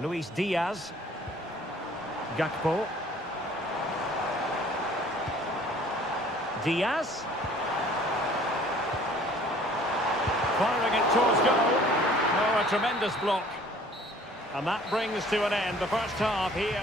Luis Diaz. Gakpo. Diaz. Firing it towards goal. Oh, a tremendous block. And that brings to an end the first half here.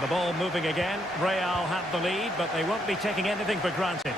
The ball moving again. Real have the lead, but they won't be taking anything for granted.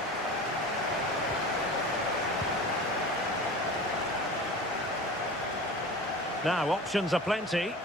Now, options are plenty.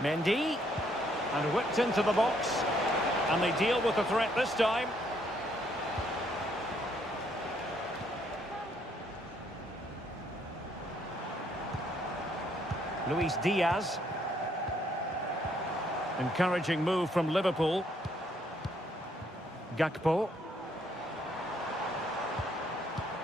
Mendy. And whipped into the box. And they deal with the threat this time. Luis Diaz. Encouraging move from Liverpool. Gakpo.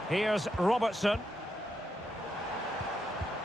Here's Robertson.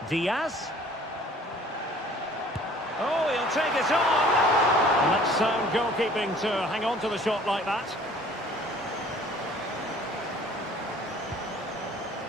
Diaz. Oh, he'll take it on. And that's sound goalkeeping to hang on to the shot like that.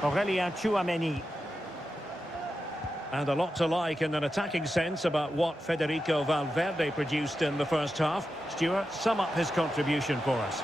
Aurélien Tchouaméni. And a lot to like in an attacking sense about what Federico Valverde produced in the first half. Stuart, sum up his contribution for us.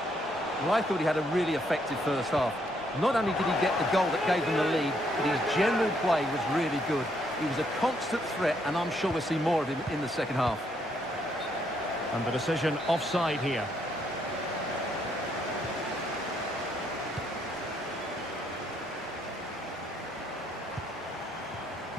Well, I thought he had a really effective first half. Not only did he get the goal that gave them the lead, but his general play was really good. He was a constant threat, and I'm sure we'll see more of him in the second half. And the decision offside here.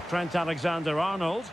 Trent Alexander-Arnold.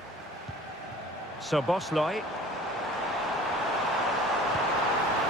Szoboszlai.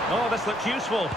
Oh, this looks useful.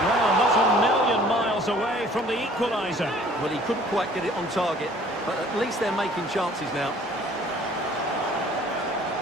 Well, not a million miles away from the equaliser. Well, he couldn't quite get it on target, but at least they're making chances now.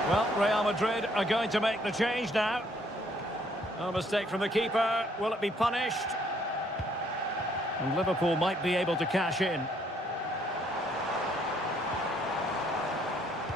Well, Real Madrid are going to make the change now. A mistake from the keeper. Will it be punished? And Liverpool might be able to cash in.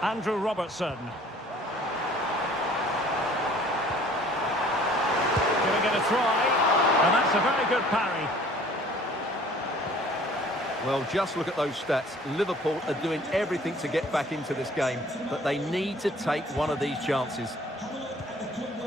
Andrew Robertson. Giving it a try. And that's a very good parry. Well, just look at those stats. Liverpool are doing everything to get back into this game, but they need to take one of these chances.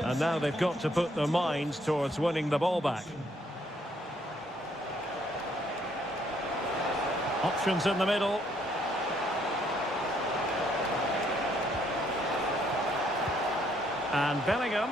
And now they've got to put their minds towards winning the ball back. Options in the middle. And Bellingham.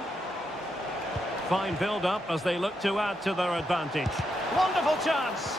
Fine build-up as they look to add to their advantage. Wonderful chance.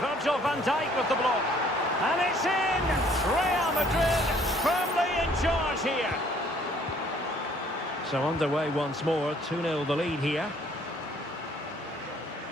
Virgil van Dijk with the block. And it's in! Real Madrid firmly in charge here. So underway once more, 2-0 the lead here.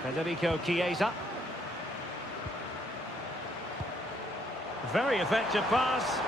Federico Chiesa. Very effective pass.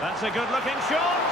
That's a good-looking shot.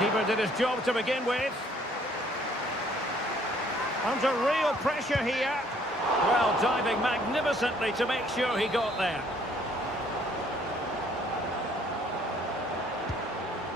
Keeper did his job to begin with. Under real pressure here. Well, diving magnificently to make sure he got there.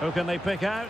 Who can they pick out?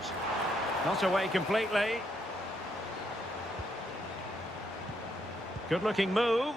Not away completely. Good-looking move.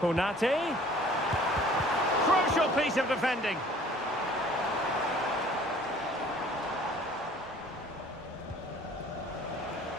Konate. Crucial piece of defending.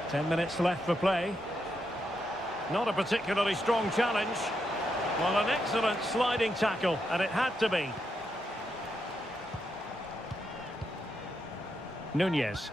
Ten minutes left for play. Not a particularly strong challenge. Well, an excellent sliding tackle, and it had to be. Nunez.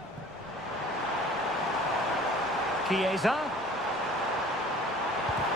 Chiesa.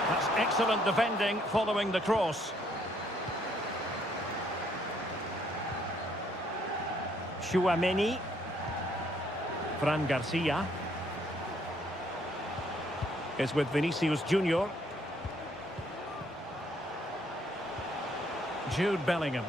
That's excellent defending following the cross. Tchouaméni. Fran Garcia. Is with Vinicius Junior. Jude Bellingham.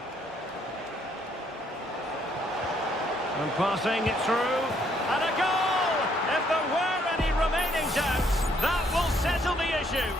And passing it through. And a goal! If there were any remaining doubts, that will settle the issue.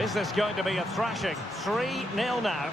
Is this going to be a thrashing? 3-0 now.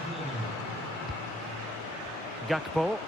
Gakpo.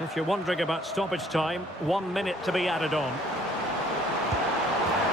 If you're wondering about stoppage time, 1 minute to be added on.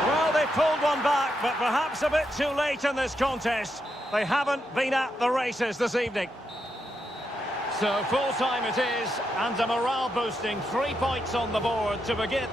Well, they pulled one back, but perhaps a bit too late in this contest. They haven't been at the races this evening. So full time it is, and a morale boosting 3 points on the board to begin.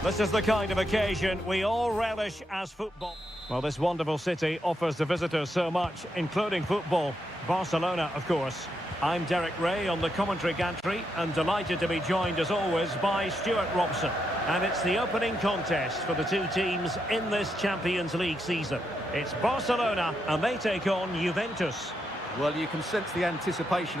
This is the kind of occasion we all relish as football. Well, this wonderful city offers the visitors so much, including football. Barcelona, of course. I'm Derek Ray on the commentary gantry and delighted to be joined, as always, by Stuart Robson. And it's the opening contest for the two teams in this Champions League season. It's Barcelona, and they take on Juventus. Well, you can sense the anticipation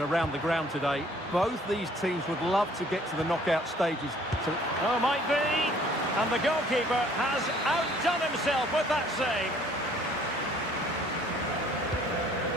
around the ground today. Both these teams would love to get to the knockout stages. So... Oh, might be. And the goalkeeper has outdone himself with that save.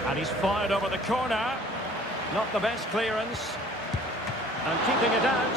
And he's fired over the corner. Not the best clearance. And keeping it out.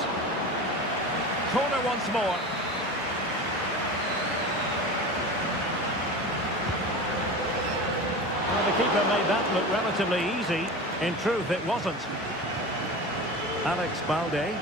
Corner once more. Well, the keeper made that look relatively easy. In truth, it wasn't. Alex Balde.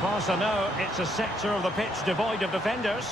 Barca know it's a sector of the pitch devoid of defenders.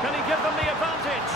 Can he give them the advantage?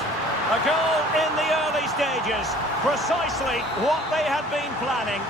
A goal in the early stages. Precisely what they had been planning.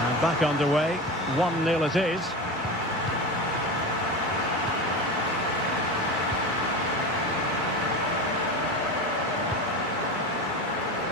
And back underway. 1-0 it is.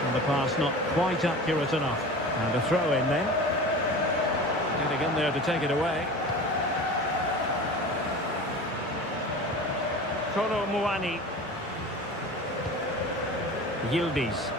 And the pass not quite accurate enough. And a throw in then. Getting in there to take it away. Kolo Muani. Yildiz.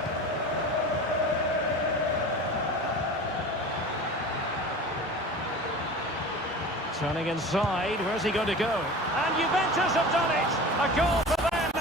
Turning inside, where's he going to go? And Juventus have done it! A goal for them!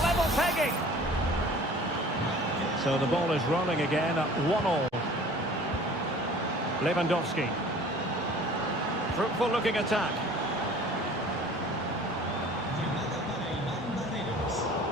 Level pegging! So the ball is rolling again at 1-1. Lewandowski. Fruitful looking attack.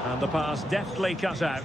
And the pass deftly cut out.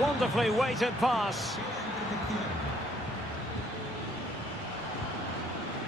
Wonderfully weighted pass.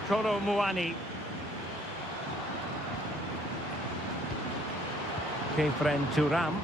Kolo Muani. Kefren Turam.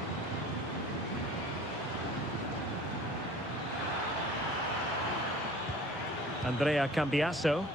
Andrea Cambiasso.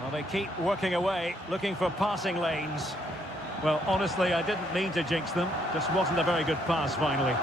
Well, they keep working away, looking for passing lanes. Well, honestly, I didn't mean to jinx them. Just wasn't a very good pass, finally.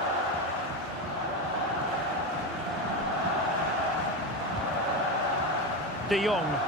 De Jong.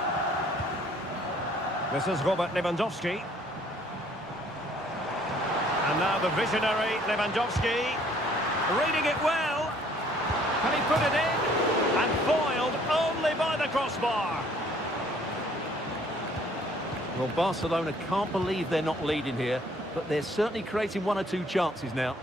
This is Robert Lewandowski. And now the visionary Lewandowski. Reading it well. Can he put it in? And foiled only by the crossbar. Well, Barcelona can't believe they're not leading here, but they're certainly creating one or two chances now.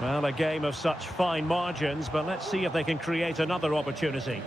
Well, a game of such fine margins, but let's see if they can create another opportunity.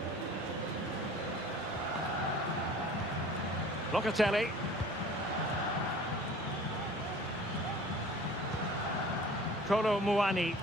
Locatelli. Kolo Muani.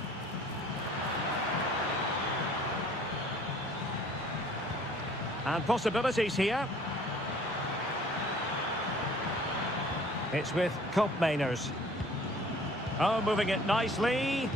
And possibilities here. It's with Koopmeiners. Oh, moving it nicely.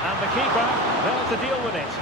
And the keeper there to deal with it.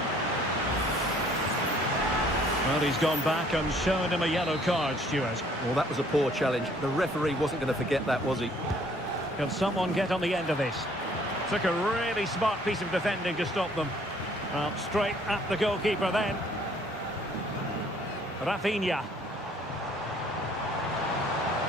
Well, he's gone back and shown him a yellow card, Stuart. Well, that was a poor challenge. The referee wasn't going to forget that, was he? Can someone get on the end of this? Took a really smart piece of defending to stop them. Straight at the goalkeeper then. Rafinha.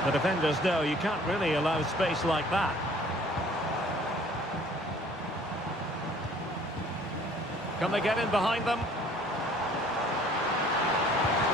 The defenders know you can't really allow space like that. Can they get in behind them?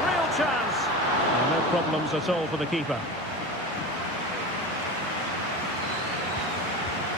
Real chance. And no problems at all for the keeper.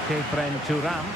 Kefren Turam.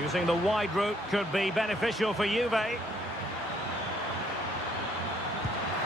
Using the wide route could be beneficial for Juve.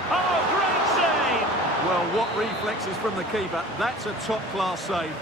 Oh, great save! Well, what reflexes from the keeper. That's a top-class save.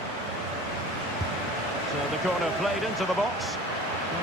So the corner played into the box.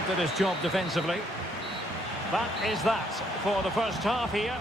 Did his job defensively. That is that for the first half here.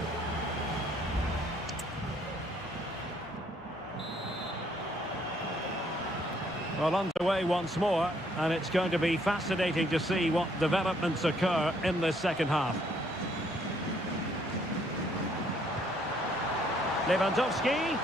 Well, underway once more, and it's going to be fascinating to see what developments occur in this second half. Lewandowski.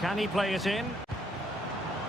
Can he play it in?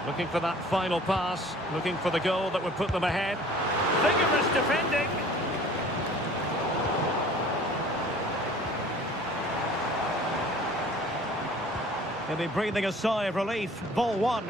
Looking for that final pass, looking for the goal that would put them ahead. Vigorous defending. He'll be breathing a sigh of relief. Ball one.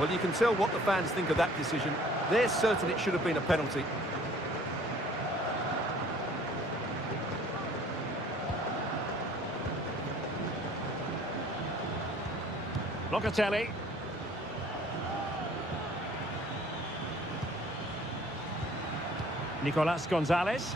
Well, you can tell what the fans think of that decision. They're certain it should have been a penalty. Locatelli. Nicolas Gonzalez.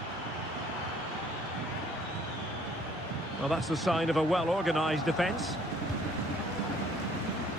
Well, that's the sign of a well-organised defence.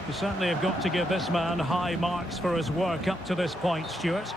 You certainly have got to give this man high marks for his work up to this point, Stuart.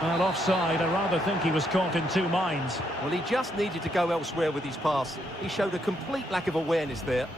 And offside, I rather think he was caught in two minds. Well, he just needed to go elsewhere with his pass. He showed a complete lack of awareness there.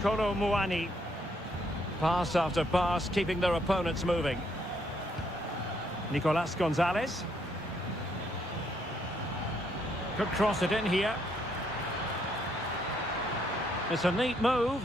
Kolo Muani. Pass after pass, keeping their opponents moving. Nicolas Gonzalez. Could cross it in here. It's a neat move.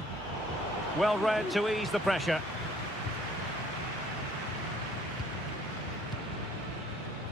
Well read to ease the pressure.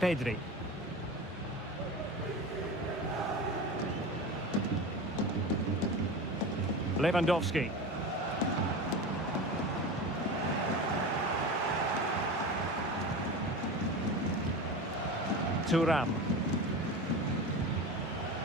Pedri. Lewandowski. Thuram.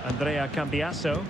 Andrea Cambiasso.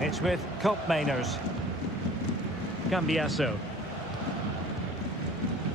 It's with Koopmeiners. Cambiasso.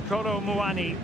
Kolo Muani.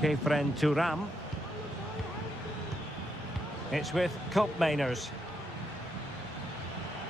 Kefren Thuram. It's with Koopmeiners.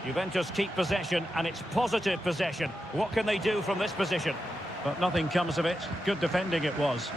Juventus keep possession, and it's positive possession. What can they do from this position? But nothing comes of it. Good defending it was.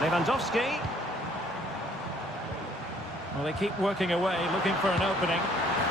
Lewandowski. Well, they keep working away, looking for an opening.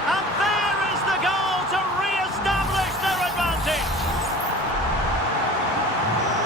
And there is the goal to re-establish their advantage!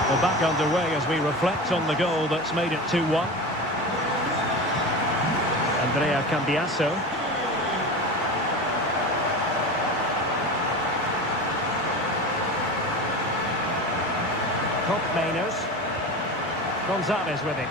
Well, back underway as we reflect on the goal that's made it 2-1. Andrea Cambiasso. Koopmeiners. Gonzalez with it.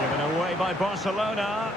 Given away by Barcelona.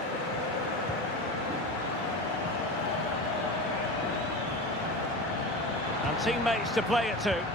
And teammates to play it to.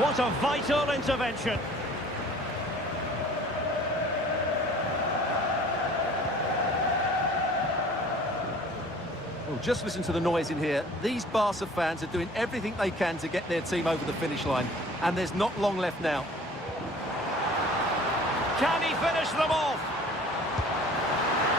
What a vital intervention. Well, just listen to the noise in here. These Barca fans are doing everything they can to get their team over the finish line. And there's not long left now. Can he finish them off?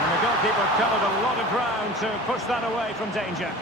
And the goalkeeper covered a lot of ground to push that away from danger.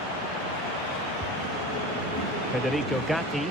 Federico Gatti.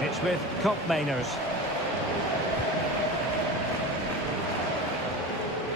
It's with Koopmeiners.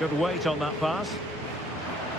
Good weight on that pass.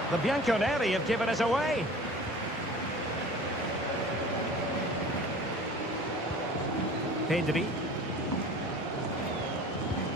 The Bianconeri have given us away. Pedri.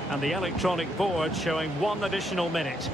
And the electronic board showing one additional minute.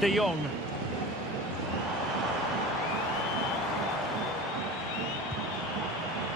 De Jong.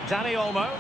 Dani Olmo.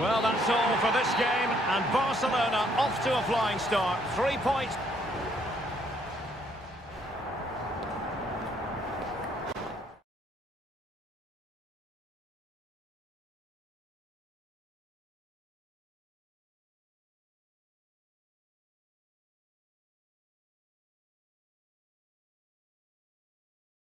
Well, that's all for this game, and Barcelona off to a flying start. 3 points.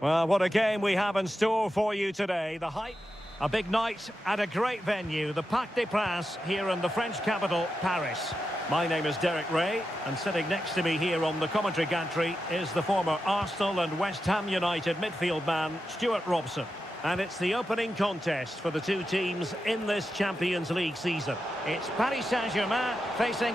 Well, what a game we have in store for you today. The hype, a big night at a great venue, the Parc des Princes here in the French capital, Paris. My name is Derek Ray, and sitting next to me here on the commentary gantry is the former Arsenal and West Ham United midfield man, Stuart Robson. And it's the opening contest for the two teams in this Champions League season. It's Paris Saint-Germain facing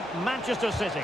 Manchester City.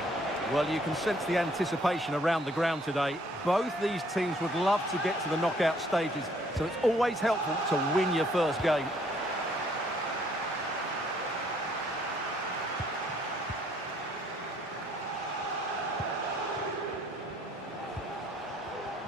Well, you can sense the anticipation around the ground today. Both these teams would love to get to the knockout stages, so it's always helpful to win your first game.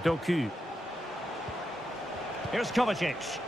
Doku. Here's Kovacic.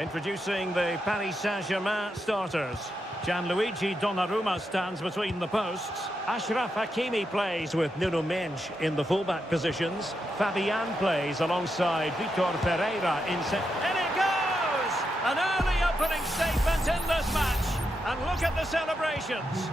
Introducing the Paris Saint-Germain starters. Gianluigi Donnarumma stands between the posts. Achraf Hakimi plays with Nuno Mendes in the fullback positions. Fabian plays alongside Vitor Pereira in centre. In it goes! An early opening statement in this match. And look at the celebrations.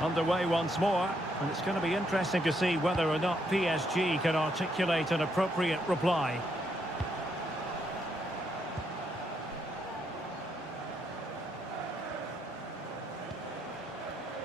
Underway once more, and it's going to be interesting to see whether or not PSG can articulate an appropriate reply.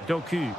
Doku.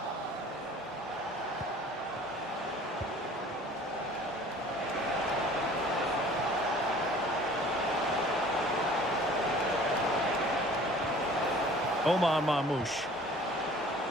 Omar Marmoush.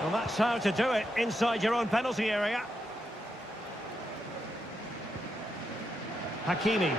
Well, that's how to do it inside your own penalty area. Hakimi.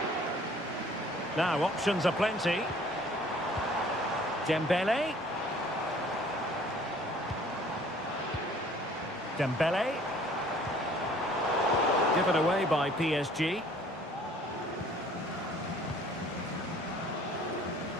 Now, options are plenty. Dembele. Dembele. Given away by PSG.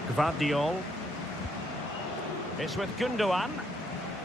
Gvardiol. It's with Gundogan.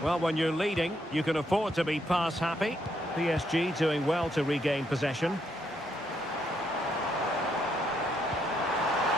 Well, when you're leading, you can afford to be pass happy. PSG doing well to regain possession.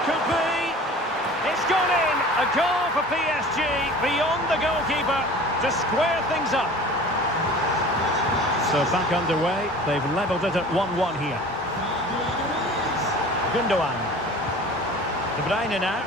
Could be. It's gone in. A goal for PSG beyond the goalkeeper to square things up. So back underway. They've levelled it at 1-1 here. Gundogan. De Bruyne now.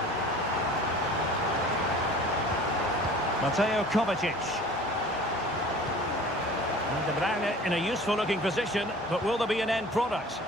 Mateo Kovacic. And De Bruyne in a useful-looking position, but will there be an end product?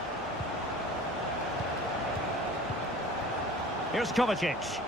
Here's Kovacic.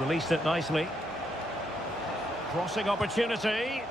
Released it nicely. Crossing opportunity.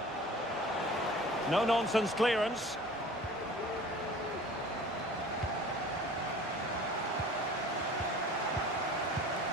No-nonsense clearance.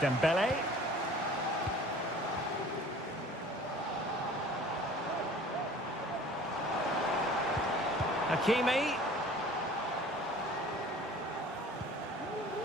Dembele. Hakimi.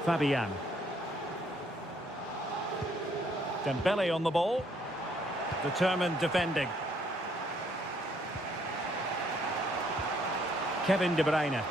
Fabian. Dembele on the ball. Determined defending. Kevin De Bruyne.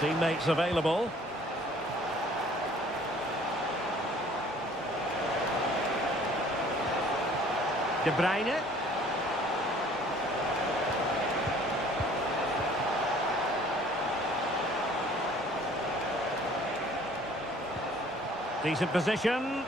Teammates available. De Bruyne. Decent position.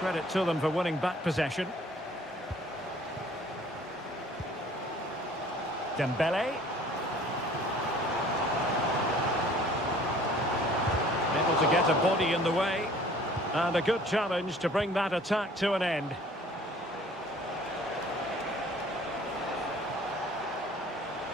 Credit to them for winning back possession. Dembele. Able to get a body in the way. And a good challenge to bring that attack to an end.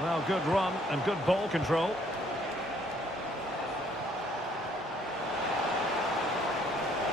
Well, good run and good ball control.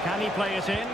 Can he play it in?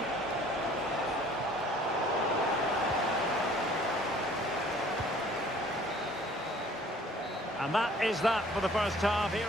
And that is that for the first half here.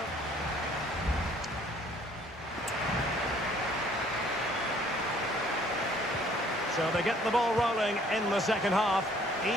So they get the ball rolling in the second half.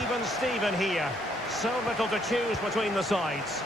Even Steven here. So little to choose between the sides.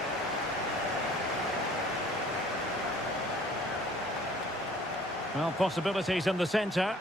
Well, possibilities in the centre.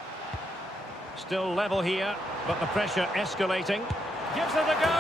Still level here, but the pressure escalating. Gives it a go.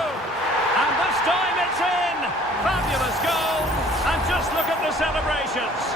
And this time it's in! Fabulous goal! And just look at the celebration. congratulations.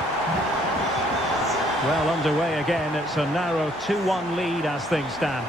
Well underway again. It's a narrow 2-1 lead as things stand.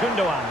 Gundogan.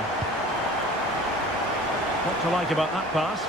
What to like about that pass?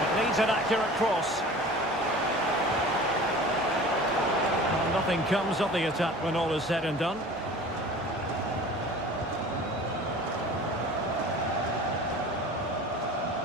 It needs an accurate cross. Well, nothing comes of the attack when all is said and done.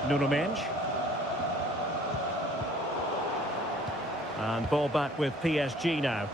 Nuno Mendes. And ball back with PSG now.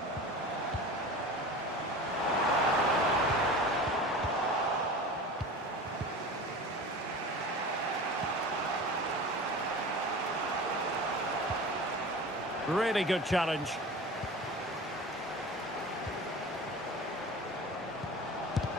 Really good challenge.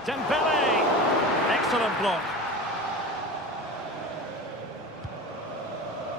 Dembele! Excellent block.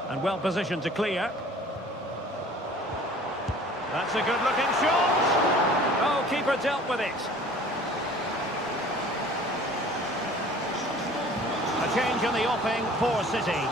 And well positioned to clear. That's a good-looking shot. Oh, keeper dealt with it. A change in the offing for City.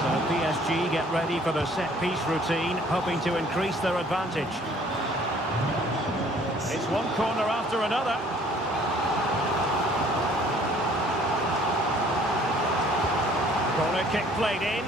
So PSG get ready for their set-piece routine, hoping to increase their advantage. It's one corner after another. Corner kick played in.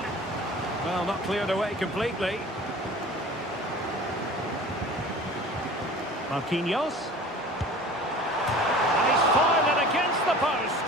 Well, not cleared away completely. Marquinhos. And he's fired it against the post.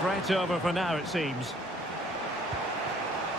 Threat over for now, it seems.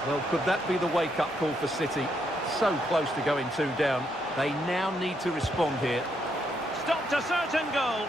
Well, could that be the wake-up call for City? So close to going 2 down. They now need to respond here. Stopped a certain goal.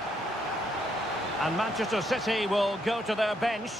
And Manchester City will go to their bench.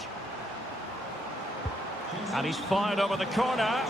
And he's fired over the corner.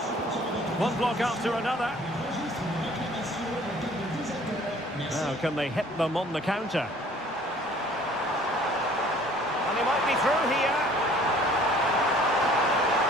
One block after another. Now, can they hit them on the counter? And he might be through here.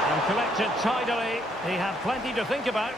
And collected tidily. He had plenty to think about.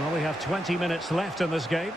Well, we have 20 minutes left in this game.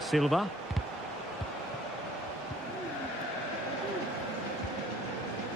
Silva.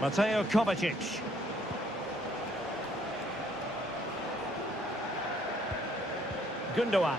Mateo Kovacic. Gundogan.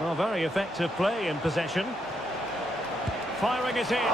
Well, very effective play in possession. Firing it in.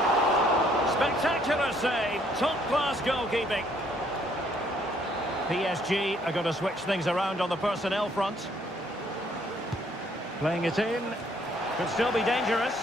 Spectacular save. Top-class goalkeeping. PSG are going to switch things around on the personnel front. Playing it in. Could still be dangerous.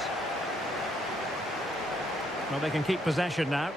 Well, they can keep possession now.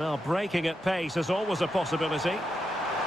Well, breaking at pace is always a possibility.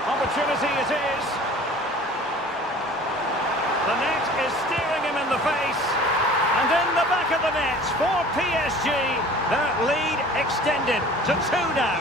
Opportunity it is. The net is staring him in the face. And in the back of the net for PSG. Their lead extended to 2 now.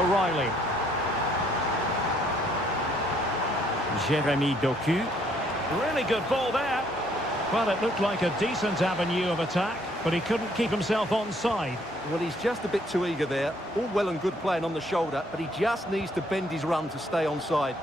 O'Reilly. Jeremy Doku. Really good ball there. Well, it looked like a decent avenue of attack, but he couldn't keep himself onside. Well, he's just a bit too eager there. All well and good playing on the shoulder, but he just needs to bend his run to stay onside.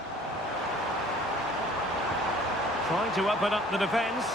Trying to open up the defence.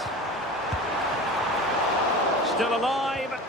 Still alive.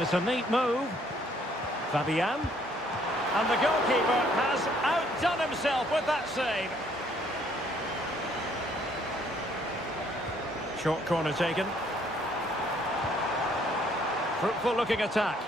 It's a neat move. Fabian. And the goalkeeper has outdone himself with that save. Short corner taken. Fruitful looking attack.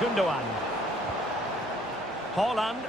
Gundogan. Haaland.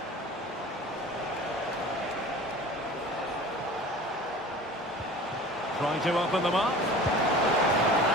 Trying to open them up.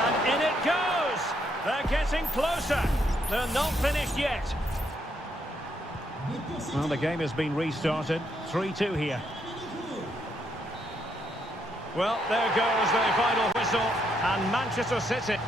And in it goes! They're getting closer. They're not finished yet. Well, the game has been restarted. 3-2 here. Well, there goes the final whistle. And Manchester City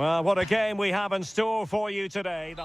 Well, what a game we have in store for you today.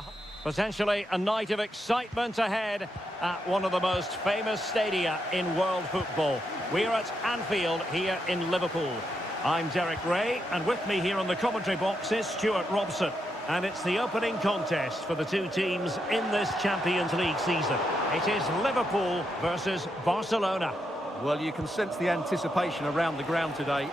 Potentially a night of excitement ahead at one of the most famous stadia in world football. We're at Anfield here in Liverpool. I'm Derek Ray, and with me here on the commentary box is Stuart Robson. And it's the opening contest for the two teams in this Champions League season. It is Liverpool versus Barcelona. Well, you can sense the anticipation around the ground today.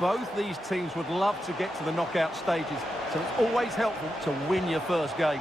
Both these teams would love to get to the knockout stages, so it's always helpful to win your first game.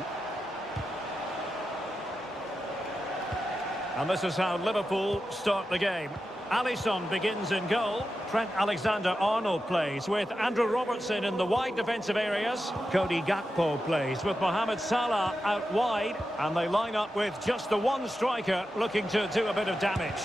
And this is how Liverpool start the game. Alisson begins in goal. Trent Alexander-Arnold plays with Andrew Robertson in the wide defensive areas. Cody Gakpo plays with Mohamed Salah out wide. And they line up with just the one striker looking to do a bit of damage.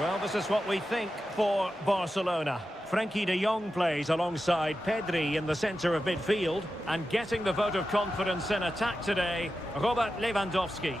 Well, this is what we think for Barcelona. Frenkie de Jong plays alongside Pedri in the centre of midfield. And getting the vote of confidence in attack today, Robert Lewandowski.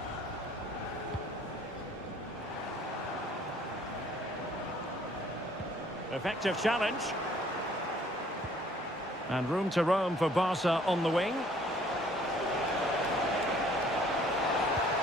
Effective challenge. And room to roam for Barca on the wing.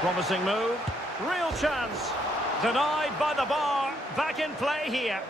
Promising move. Real chance. Denied by the bar. Back in play here.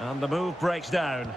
And the move breaks down.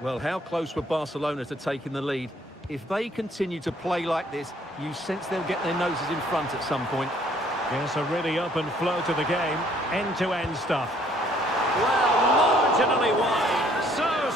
Well, how close were Barcelona to taking the lead? If they continue to play like this, you sense they'll get their noses in front at some point. Yes, a really open flow to the game. End-to-end stuff. Well, marginally wide.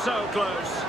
So close.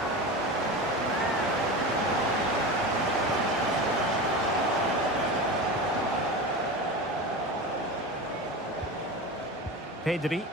Pedri.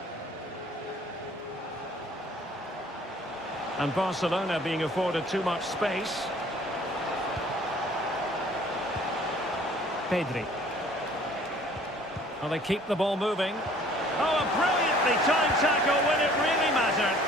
And Barcelona being afforded too much space. Pedri. Well, they keep the ball moving. Oh, a brilliantly timed tackle when it really mattered.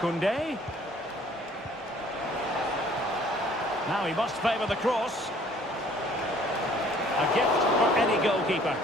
Koundé. Now he must favour the cross. A gift for any goalkeeper.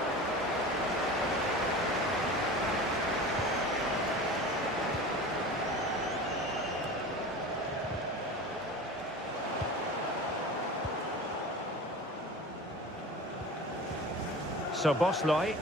So Bosley.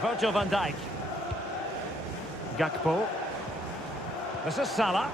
Virgil van Dijk. Gakpo. This is Salah.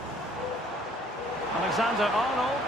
Alexander-Arnold.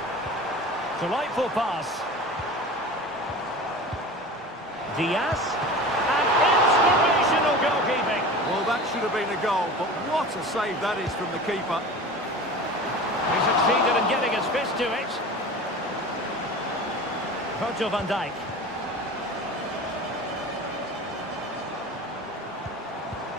Delightful pass. Diaz. And inspirational goalkeeping. Well, that should have been a goal, but what a save that is from the keeper. He succeeded in getting his fist to it. Virgil van Dijk.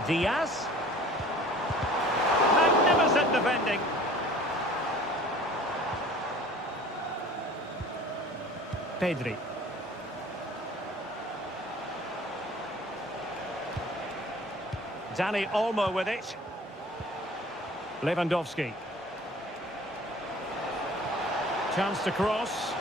Diaz. Magnificent defending. Pedri. Dani Olmo with it. Lewandowski. Chance to cross.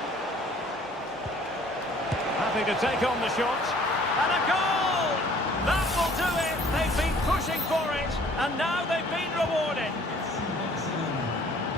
Happy to take on the shot. And a goal! That will do it! They've been pushing for it, and now they've been rewarded.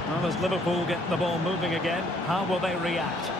Well, as Liverpool get the ball moving again, how will they react?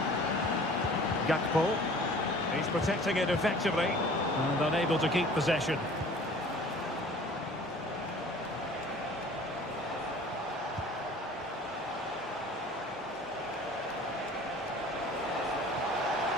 Gakpo. He's protecting it effectively, and unable to keep possession.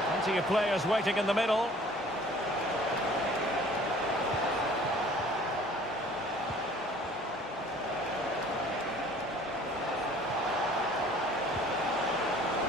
Plenty of players waiting in the middle.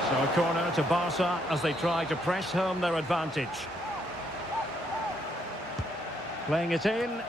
So a corner to Barca as they try to press home their advantage. Playing it in.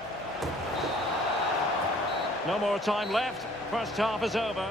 No more time left. First half is over.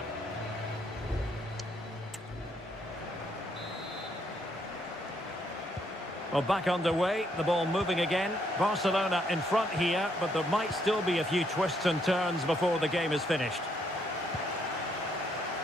Well, back underway, the ball moving again. Barcelona in front here, but there might still be a few twists and turns before the game is finished.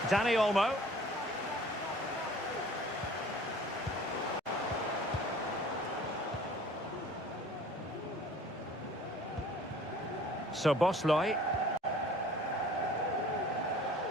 Dani Olmo. So Bosley.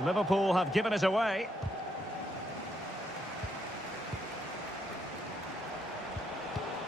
Liverpool have given it away.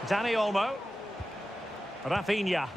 Dani Olmo. Rafinha.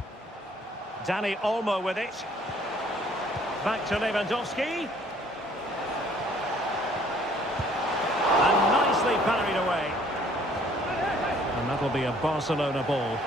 Dani Olmo with it. Back to Lewandowski. And nicely parried away. And that'll be a Barcelona ball.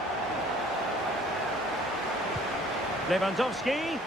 Lewandowski.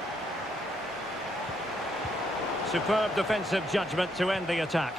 Superb defensive judgment to end the attack.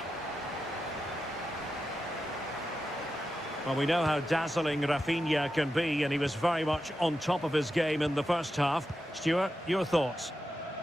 Well, we know how dazzling Rafinha can be, and he was very much on top of his game in the first half. Stuart, your thoughts?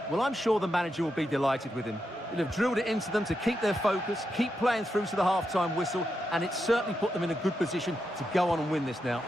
Well, I'm sure the manager will be delighted with him. He'll have drilled it into them to keep their focus, keep playing through to the half-time whistle, and it's certainly put them in a good position to go on and win this now.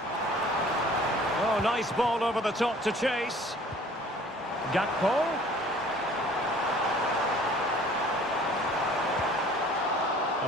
Oh, nice ball over the top to chase. Gakpo.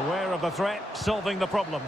Aware of the threat, solving the problem.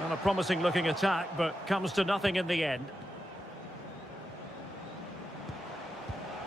Well, a promising looking attack, but comes to nothing in the end.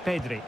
Pedri.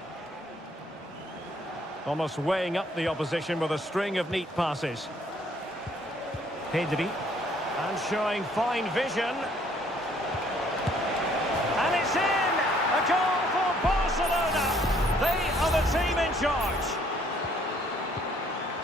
Almost weighing up the opposition with a string of neat passes. Pedri. And showing fine vision. And it's in! A goal for Barcelona! They are the team in charge.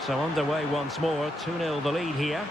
So underway once more, 2-0 the lead here.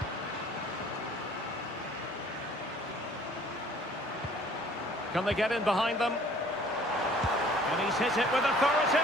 Can they get in behind them? And he's hit it with authority!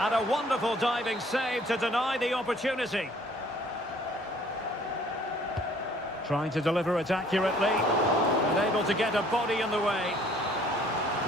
And a wonderful diving save to deny the opportunity. Trying to deliver it accurately. And able to get a body in the way.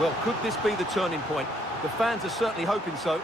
Well, could this be the turning point? The fans are certainly hoping so.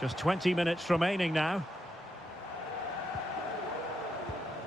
Just 20 minutes remaining now.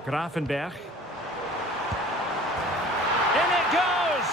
Grafenberg. In it goes!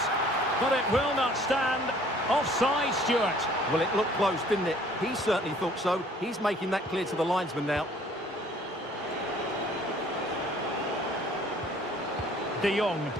But it will not stand. Offside, Stuart. Well, it looked close, didn't it? He certainly thought so. He's making that clear to the linesman now. De Jong.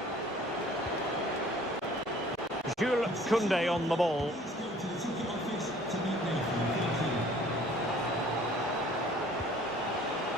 Jules Koundé on the ball.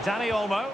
Dani Olmo.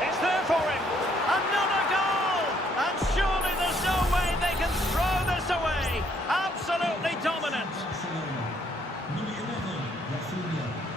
It's there for him. Another goal! And surely there's no way they can throw this away. Absolutely dominant.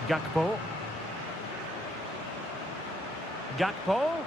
Gakpo. Gakpo.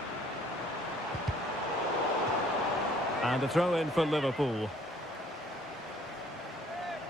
And a throw in for Liverpool.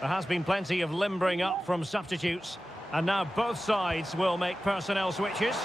There has been plenty of limbering up from substitutes. And now both sides will make personnel switches.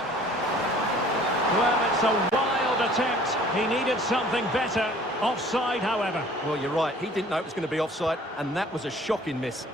Well, it's a wild attempt. He needed something better. Offside, however. Well, you're right. He didn't know it was going to be offside, and that was a shocking miss.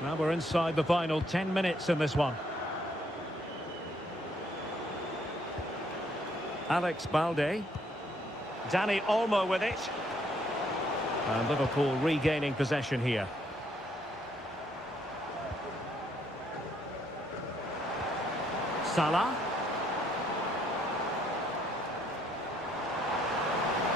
Now we're inside the final 10 minutes in this one. Alex Balde. Dani Olmo with it. And Liverpool regaining possession here. Salah.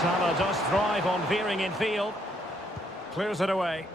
Salah does thrive on veering in field. Clears it away.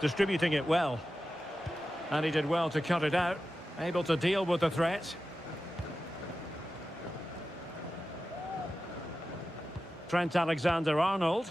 Distributing it well. And he did well to cut it out. Able to deal with the threat. Trent Alexander-Arnold.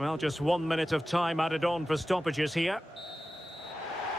Well, just 1 minute of time added on for stoppages here.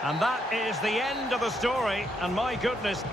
And that is the end of the story. And my goodness,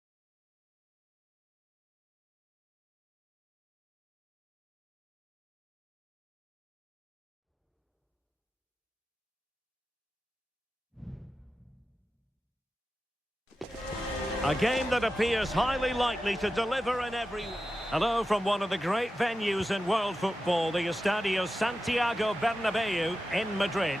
A game that appears highly likely to deliver in every... Hello from one of the great venues in world football, the Estadio Santiago Bernabeu in Madrid.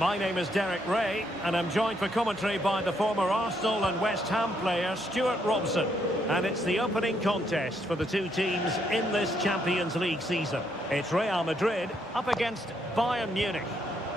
My name is Derek Ray, and I'm joined for commentary by the former Arsenal and West Ham player Stuart Robson. And it's the opening contest for the two teams in this Champions League season. It's Real Madrid up against Bayern Munich.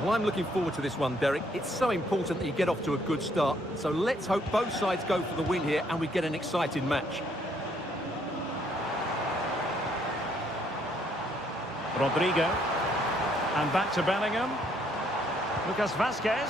Well, I'm looking forward to this one, Derek. It's so important that you get off to a good start. So let's hope both sides go for the win here and we get an exciting match. Rodrigo. And back to Bellingham. Lucas Vazquez.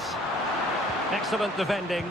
Excellent defending.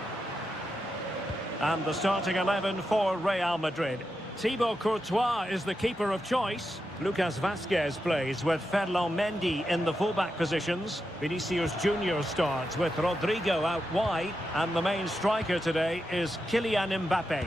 And the starting 11 for Real Madrid. Thibaut Courtois is the keeper of choice. Lucas Vazquez plays with Ferland Mendy in the fullback positions. Vinicius Junior starts with Rodrigo out wide. And the main striker today is Kylian Mbappe.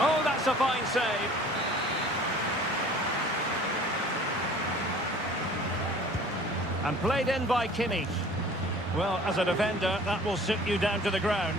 Oh, that's a fine save. And played in by Kimmich. Well, as a defender, that will sit you down to the ground.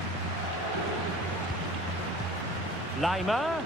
Lima.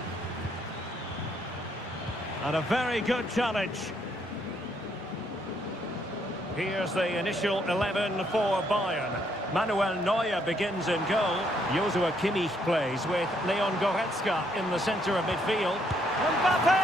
And a very good challenge. Here's the initial 11 for Bayern. Manuel Neuer begins in goal. Joshua Kimmich plays with Leon Goretzka in the centre of midfield. Mbappe!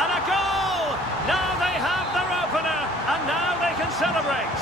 And a goal! Now they have their opener, and now they can celebrate.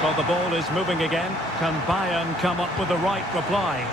Well, the ball is moving again. Can Bayern come up with the right reply?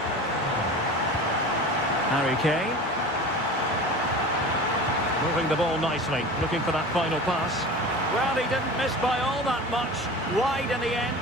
Harry Kane. Moving the ball nicely, looking for that final pass. Well, he didn't miss by all that much. Wide in the end.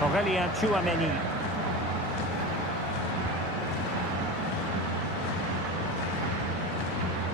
Aurélien Tchouameni.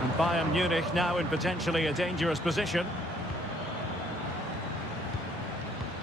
And Bayern Munich now in potentially a dangerous position.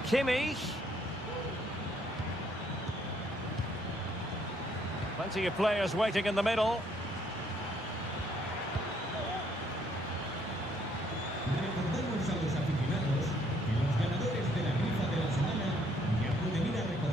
Kimmich. Plenty of players waiting in the middle.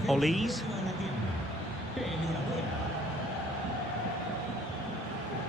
Olise.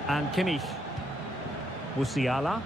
And Kimmich. Musiala.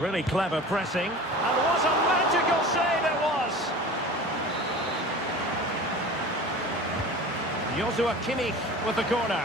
Really clever pressing. And what a magical save it was! Joshua Kimmich with the corner.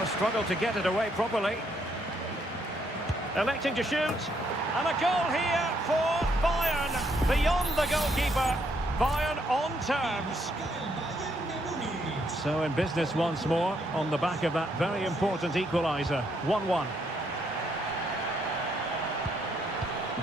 A struggle to get it away properly. Electing to shoot. And a goal here for Bayern. Beyond the goalkeeper. Bayern on terms. So in business once more on the back of that very important equaliser. 1-1.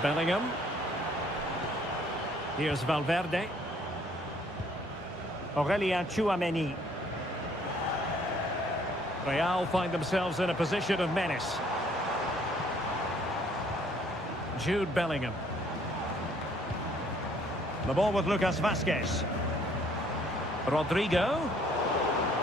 Bellingham. Here's Valverde. Aurélien Tchouameni. Real find themselves in a position of menace. Jude Bellingham. The ball with Lucas Vazquez. Rodrigo.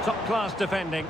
Top-class defending.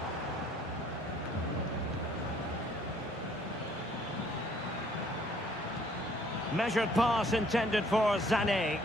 Measured pass intended for Sané.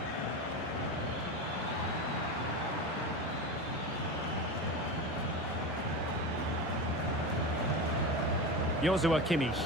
Joshua Kimmich.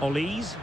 Olise.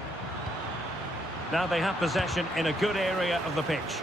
Now they have possession in a good area of the pitch.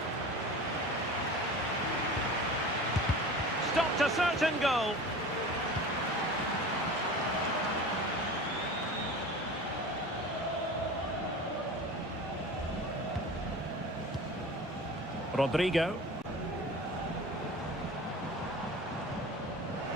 Stopped a certain goal. Rodrigo.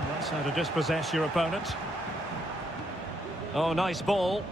That's how to dispossess your opponent. Oh, nice ball.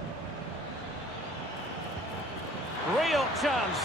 Real chance.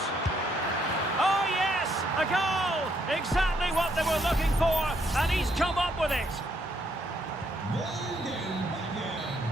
Oh, yes! A goal! Exactly what they were looking for, and he's come up with it.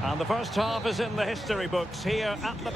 And the first half is in the history books here at the...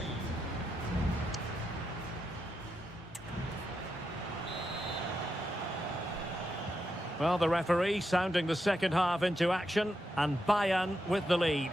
Well, the referee sounding the second half into action, and Bayern with the lead.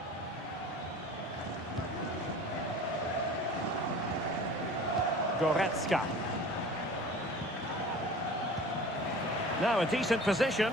Goretzka. Now a decent position.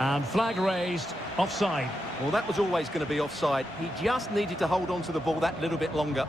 And flag raised. Offside. Well, that was always going to be offside. He just needed to hold on to the ball that little bit longer.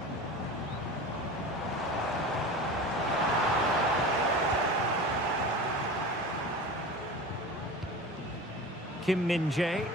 Kim Min-jae.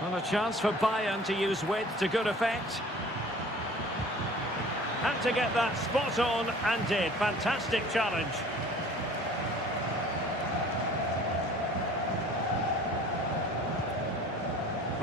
Well, a chance for Bayern to use width to good effect. Had to get that spot on and did. Fantastic challenge.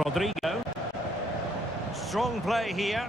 Rodrigo. Strong play here.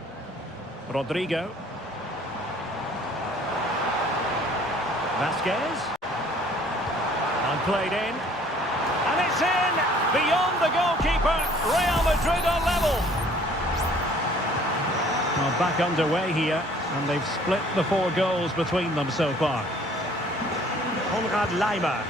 Rodrigo. Vasquez. And played in. And it's in! Beyond the goalkeeper. Real Madrid on level. Well, back underway here. And they've split the 4 goals between them so far. Konrad Laimer.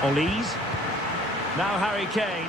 Olise. Now Harry Kane.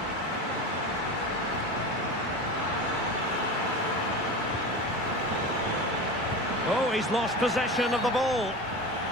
Oh, he's lost possession of the ball.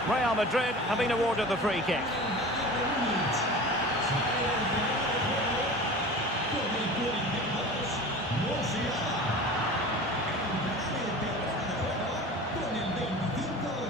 Real Madrid have been awarded the free kick.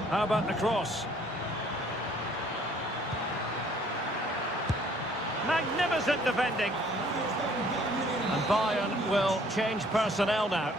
How about the cross? Magnificent defending. And Bayern will change personnel now.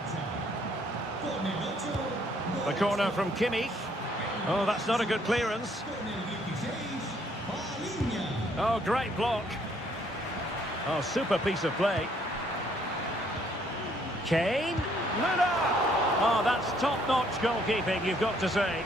The corner from Kimmich. Oh, that's not a good clearance. Oh, great block. Oh, super piece of play. Kane. Müller. Oh, that's top-notch goalkeeping, you've got to say.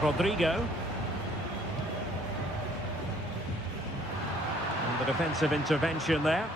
Rodrigo. And the defensive intervention there.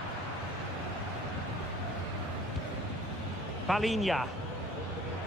Palinha.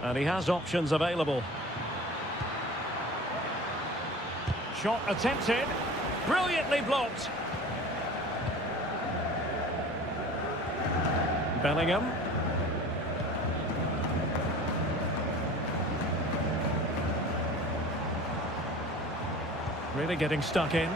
And he has options available. Shot attempted. Brilliantly blocked. Bellingham. Really getting stuck in.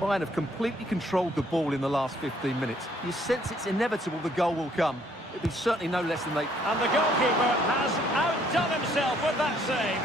Bayern have completely controlled the ball in the last 15 minutes. You sense it's inevitable the goal will come. It'll be certainly no less than they... And the goalkeeper has outdone himself with that save.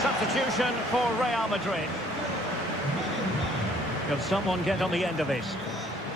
Substitution for Real Madrid. Can someone get on the end of this?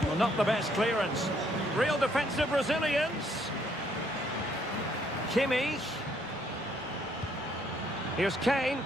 Well, not the best clearance. Real defensive resilience. Kimmich. Here's Kane.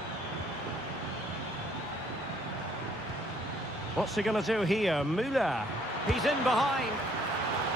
What's he going to do here? Müller. He's in behind.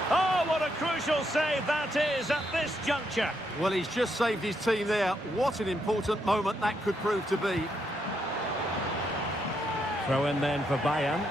Oh, what a crucial save that is at this juncture. Well, he's just saved his team there. What an important moment that could prove to be. Throw in then for Bayern.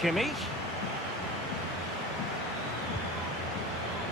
Kimmich.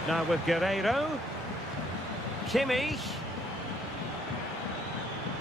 Now with Guerreiro. Kimmich.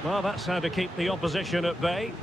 Well, that's how to keep the opposition at bay.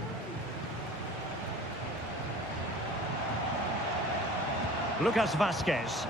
Lucas Vasquez.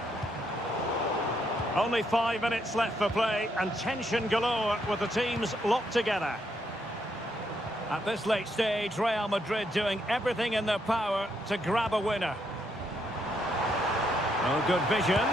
Only 5 minutes left for play and tension galore with the teams locked together. At this late stage, Real Madrid doing everything in their power to grab a winner. Oh, good vision.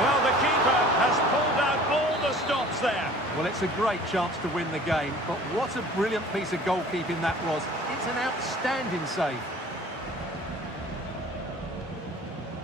Well, the keeper has pulled out all the stops there. Well, it's a great chance to win the game, but what a brilliant piece of goalkeeping that was. It's an outstanding save.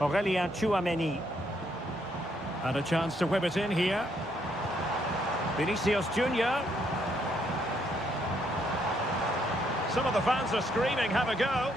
Aurelien Tchouameni. And a chance to whip it in here. Vinicius Junior. Some of the fans are screaming, have a go.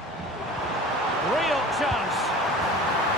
Real chance.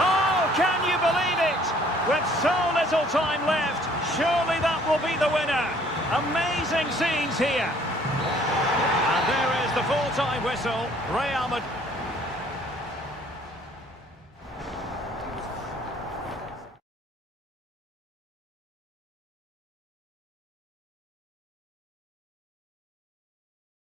Oh, can you believe it? With so little time left, surely that will be the winner. Amazing scenes here. And there is the full-time whistle. Real Madrid.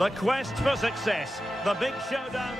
The quest for success. The big showdown.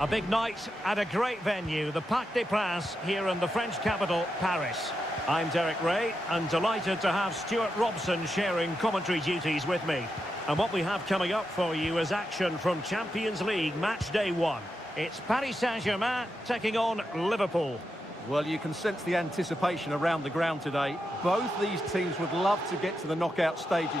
A big night at a great venue, the Parc des Princes, here in the French capital, Paris. I'm Derek Ray, and delighted to have Stuart Robson sharing commentary duties with me. And what we have coming up for you is action from Champions League match day 1. It's Paris Saint-Germain taking on Liverpool. Well, you can sense the anticipation around the ground today. Both these teams would love to get to the knockout stages,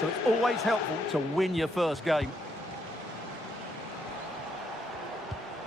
so it's always helpful to win your first game.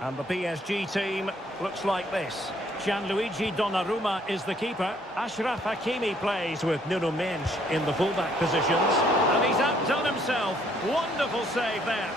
And the PSG team looks like this. Gianluigi Donnarumma is the keeper. Achraf Hakimi plays with Nuno Mendes in the fullback positions. And he's outdone himself. Wonderful save there.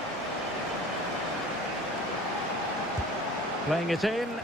Playing it in.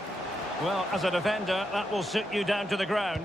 Well, as a defender, that will sit you down to the ground.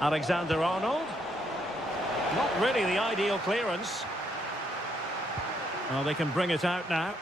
Alexander-Arnold. Not really the ideal clearance. Oh, they can bring it out now.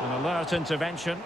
An alert intervention.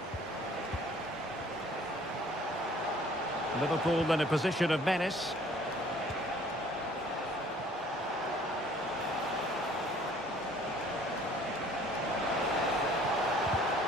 Liverpool in a position of menace.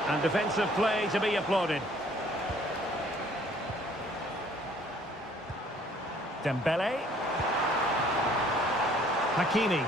And defensive play to be applauded. Dembele. Hakimi.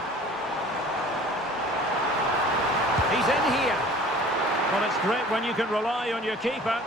He's in here. Well, it's great when you can rely on your keeper.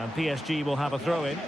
And PSG will have a throw-in.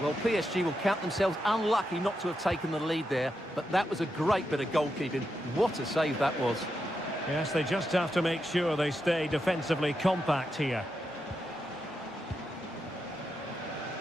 Well, PSG will count themselves unlucky not to have taken the lead there, but that was a great bit of goalkeeping. What a save that was. Yes, they just have to make sure they stay defensively compact here.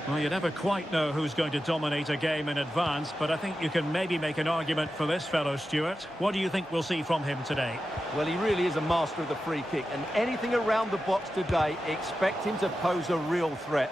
Well, you never quite know who's going to dominate a game in advance, but I think you can maybe make an argument for this fellow, Stuart. What do you think we'll see from him today? Well, he really is a master of the free kick, and anything around the box today, expect him to pose a real threat.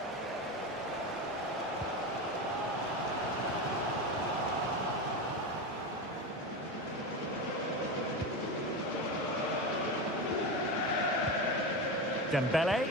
Dembele.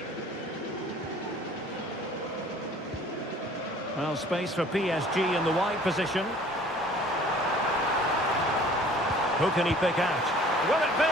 Well, space for PSG in the wide position. Who can he pick out? Will it be?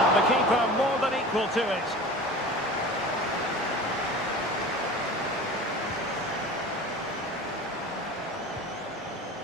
And the keeper more than equal to it.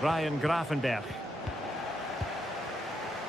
Ryan Gravenberch.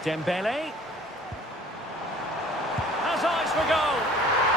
Dembele. Has eyes for goal.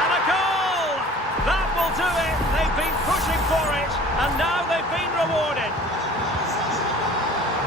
And a goal! That will do it. They've been pushing for it, and now they've been rewarded.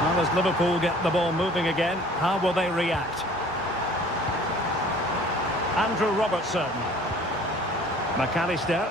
Well, as Liverpool get the ball moving again, how will they react? Andrew Robertson. McAllister.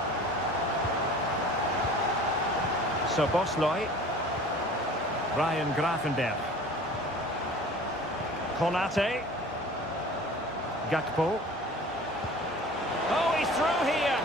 Soboslai. Ryan Gravenberch. Konate. Gakpo. Oh, he's through here.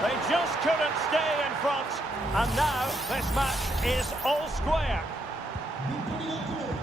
They just couldn't stay in front. And now this match is all square.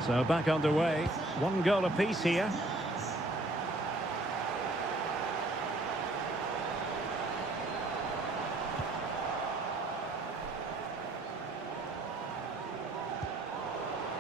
So back underway. 1 goal apiece here.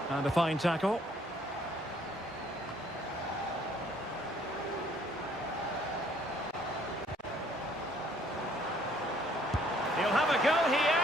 And a fine tackle. He'll have a go here.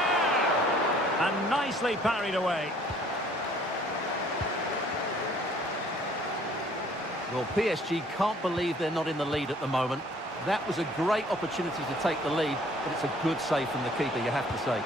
And nicely parried away. Well, PSG can't believe they're not in the lead at the moment. That was a great opportunity to take the lead, but it's a good save from the keeper, you have to say.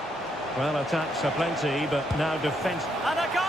Well, attacks are plenty, but now defence. And a goal!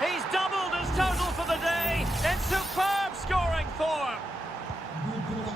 He's doubled his total for the day in superb scoring form.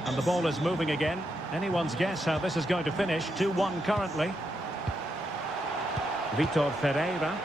And the ball is moving again. Anyone's guess how this is going to finish. 2-1 currently. Vitor Ferreira.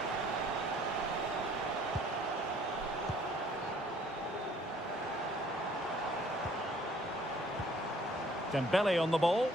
Dembele on the ball.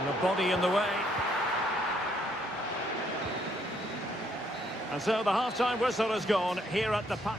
And a body in the way. And so the half-time whistle has gone here at the Parc.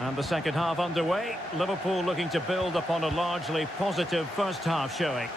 And the second half underway. Liverpool looking to build upon a largely positive first half showing.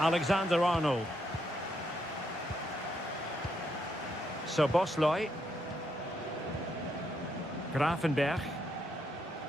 Alexander-Arnold. Szoboszlai. Grafenberg.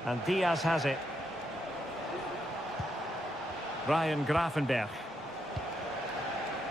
And Diaz has it. Ryan Grafenberg.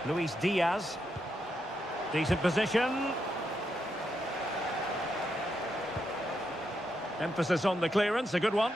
Luis Diaz. Decent position. Emphasis on the clearance, a good one.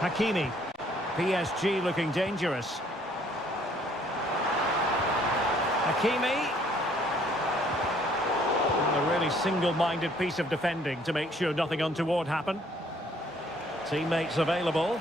Hakimi. PSG looking dangerous. Hakimi. And a really single-minded piece of defending to make sure nothing untoward happened. Teammates available.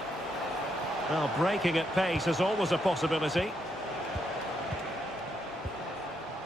Well, breaking at pace is always a possibility.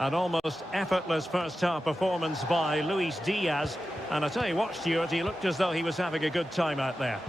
An almost effortless first-half performance by Luis Diaz. And I tell you what, Stuart, he looked as though he was having a good time out there.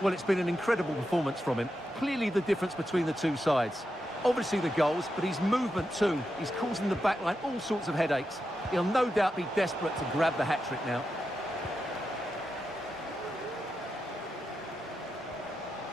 Well, it's been an incredible performance from him. Clearly the difference between the two sides. Obviously the goals, but his movement too. He's causing the backline all sorts of headaches. He'll no doubt be desperate to grab the hat-trick now.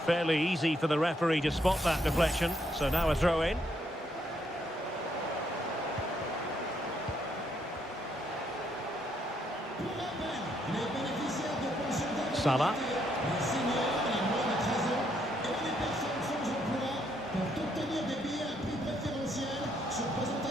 Fairly easy for the referee to spot that deflection. So now a throw-in. Salah.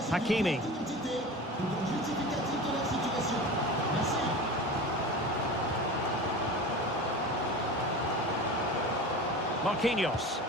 Hakimi. Marquinhos.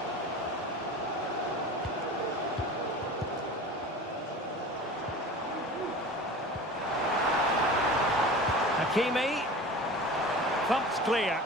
Hakimi. Thumped clear.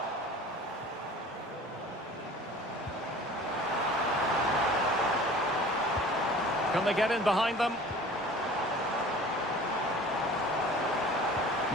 Can they get in behind them?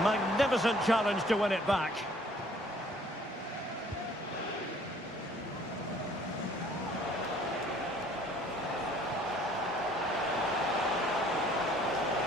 Magnificent challenge to win it back.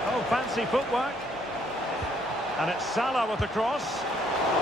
Oh, fancy footwork. And it's Salah with the cross.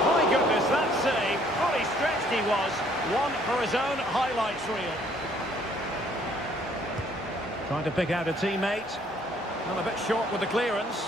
My goodness, that save. Fully stretched he was. One for his own highlights reel. Trying to pick out a teammate. Well, a bit short with the clearance.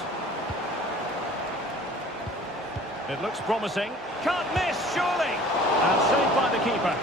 It looks promising. Can't miss, surely. And saved by the keeper.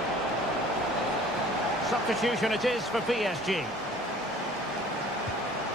Substitution it is for PSG.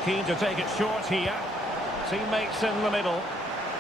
Keen to take it short here. Teammates in the middle.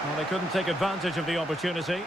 Well, they couldn't take advantage of the opportunity.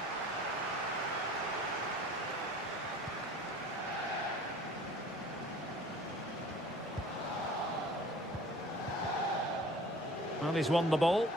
Well, he's won the ball.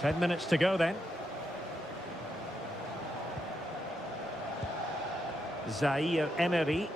10 minutes to go then. Zaire Emery.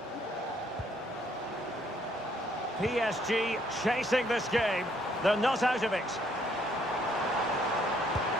PSG chasing this game. They're not out of it.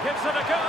Gives it a go.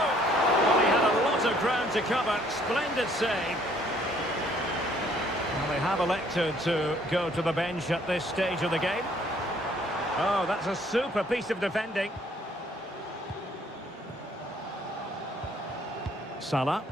Well, he had a lot of ground to cover. Splendid save. Well, they have elected to go to the bench at this stage of the game. Oh, that's a super piece of defending. Salah.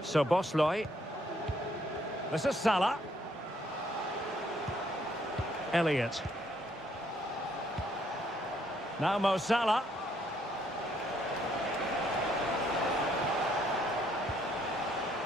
Szoboszlai. This is Salah. Elliott. Now Mo Salah.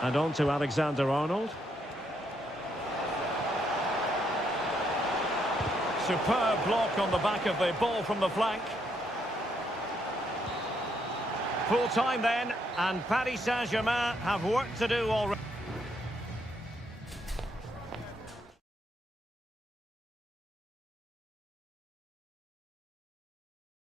And on to Alexander-Arnold. Superb block on the back of the ball from the flank. Full time then, and Paris Saint-Germain have work to do already.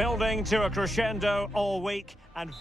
Building to a crescendo all week and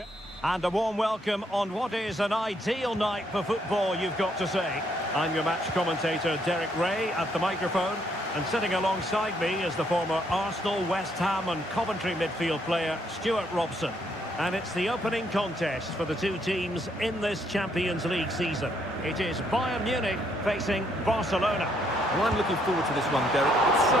a warm welcome on what is an ideal night for football, you've got to say. I'm your match commentator Derek Ray at the microphone, and sitting alongside me is the former Arsenal, West Ham and Coventry midfield player Stuart Robson. And it's the opening contest for the two teams in this Champions League season. It is Bayern Munich facing Barcelona. Well, I'm looking forward to this one, Derek. It's so...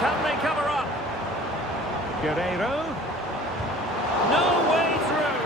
Can they cover up? Guerreiro. No way through.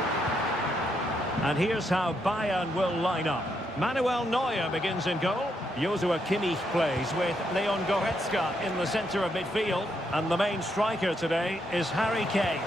And here's how Bayern will line up. Manuel Neuer begins in goal. Joshua Kimmich plays with Leon Goretzka in the centre of midfield. And the main striker today is Harry Kane.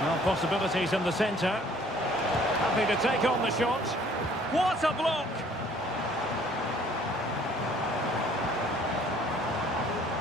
Well, possibilities in the centre. Happy to take on the shot. What a block!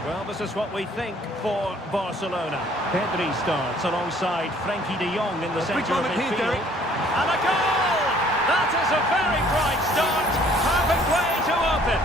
Well, this is what we think for Barcelona. Pedri starts alongside Frenkie de Jong in the centre of midfield. And a goal! That is a very bright start. Perfect way to open.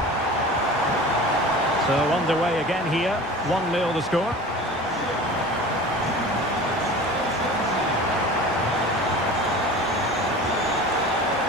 So underway again here. 1-0 the score.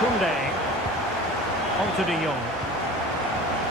Koundé. On to de Jong.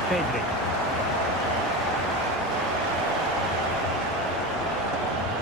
Pedri.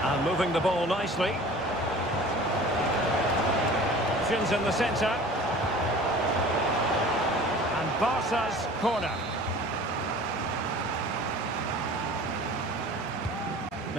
And moving the ball nicely. Options in the centre. And Barca's corner.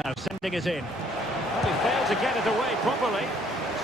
Now sending it in. He failed to get it away properly.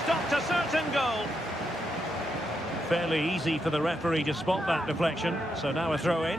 Stopped a certain goal. Fairly easy for the referee to spot that deflection. So now a throw in.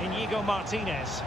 Inigo Martinez.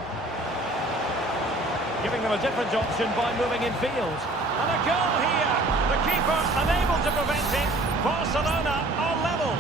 Giving them a different option by moving in field. And a goal here. The keeper unable to prevent it. Barcelona are level.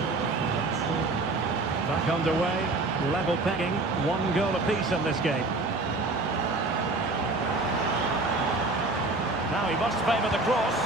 Back underway. Level pegging. 1 goal apiece in this game. Now he must favour the cross.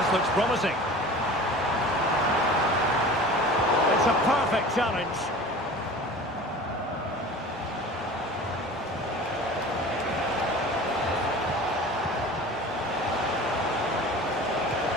This looks promising. It's a perfect challenge.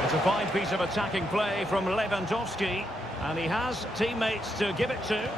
It's a fine piece of attacking play from Lewandowski, and he has teammates to give it to.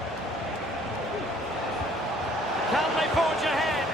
Can they forge ahead?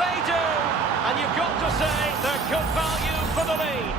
They do! And you've got to say they're good value for the lead.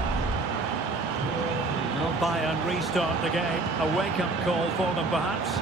Well, Bayern restart the game. A wake-up call for them, perhaps.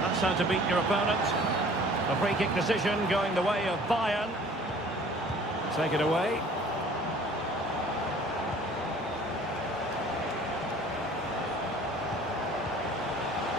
That's how to beat your opponent. A free-kick decision going the way of Bayern. Take it away.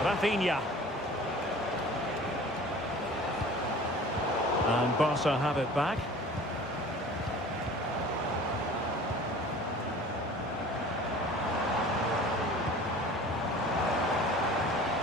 Rafinha. And Barca have it back.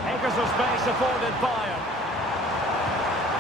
Acres of space afforded Bayern.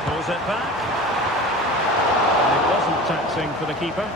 Pulls it back. And it wasn't taxing for the keeper.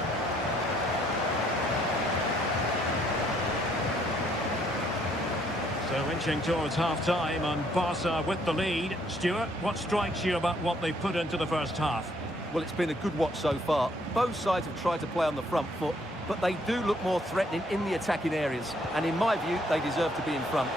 So inching towards half-time and Barca with the lead. Stuart, what strikes you about what they've put into the first half? Well, it's been a good watch so far. Both sides have tried to play on the front foot, but they do look more threatening in the attacking areas. And in my view, they deserve to be in front.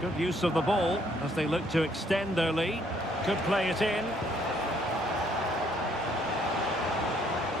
Good use of the ball as they look to extend their lead. Could play it in.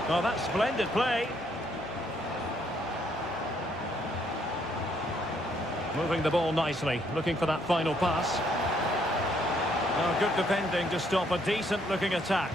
Oh, that's splendid play. Moving the ball nicely, looking for that final pass. Oh, good defending to stop a decent-looking attack.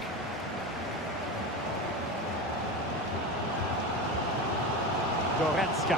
Goretzka.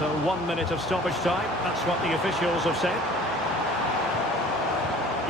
So 1 minute of stoppage time, that's what the officials have said.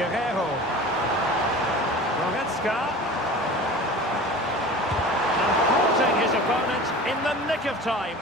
Guerreiro. Goretzka. And halting his opponent in the nick of time.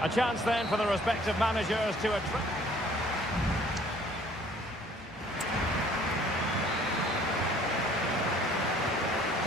A chance then for the respective managers to attract.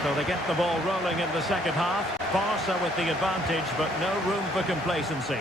So they get the ball rolling in the second half. Barca with the advantage, but no room for complacency.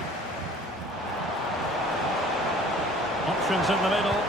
Options in the middle.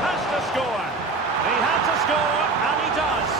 Has to score. He had to score, and he does.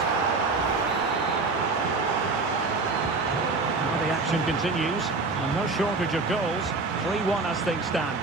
Now the action continues, and no shortage of goals. 3-1 as things stand.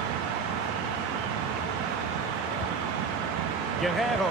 Guerrero.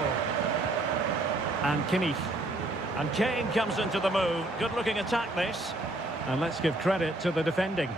And Kimmich. And Kane comes into the move. Good-looking attack, this. And let's give credit to the defending.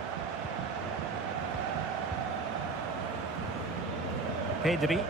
Pedri.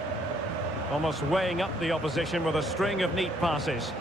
Almost weighing up the opposition with a string of neat passes.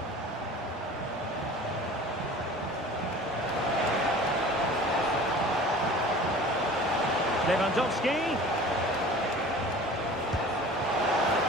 Lewandowski.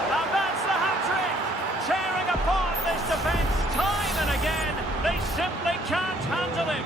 And that's the hat-trick! Tearing apart this defence time and again. They simply can't handle him.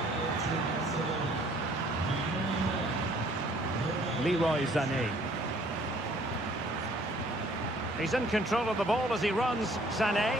Leroy Sané. He's in control of the ball as he runs, Sané.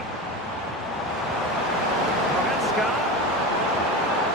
Goretzka.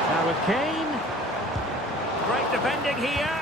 Now with Kane. Great defending here.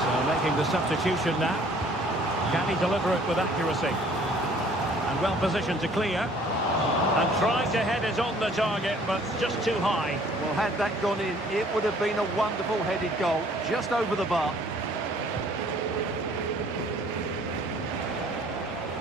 So making the substitution now. Can he deliver it with accuracy? And well positioned to clear. And trying to head it on the target, but just too high. Well, had that gone in, it would have been a wonderful headed goal, just over the bar.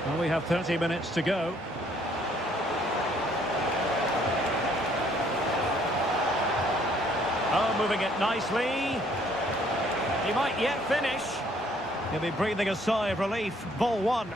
Well, we have 30 minutes to go. Oh, moving it nicely. He might yet finish. He'll be breathing a sigh of relief. Ball one.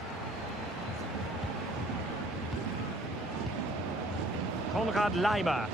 Konrad Laimer.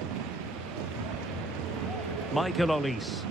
Michael Olise.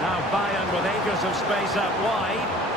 Now Bayern with acres of space out wide.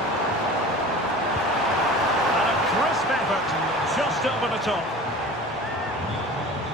Crisp effort, just over the top.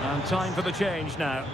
And time for the change now.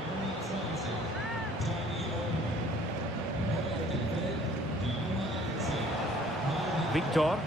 Victor.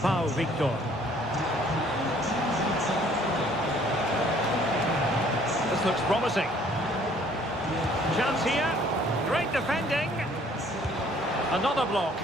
Pau Victor. This looks promising. Chance here. Great defending. Another block.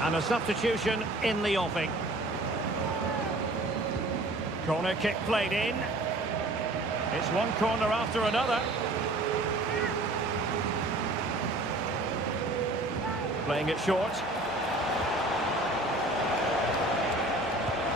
And a substitution in the offing. Corner kick played in. It's one corner after another. Playing it short.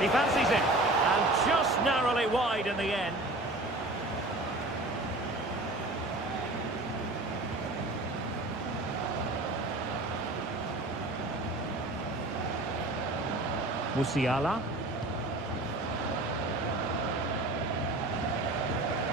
He fancies it. And just narrowly wide in the end. Musiala.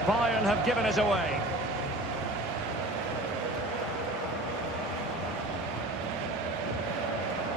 Bayern have given it away.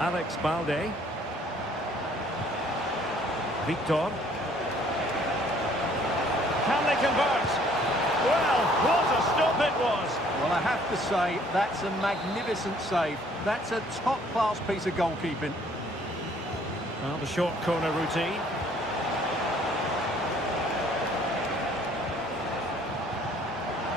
Alex Balde. Victor. Can they convert? Well, what a stop it was. Well, I have to say, that's a magnificent save. That's a top-class piece of goalkeeping. Well, the short corner routine.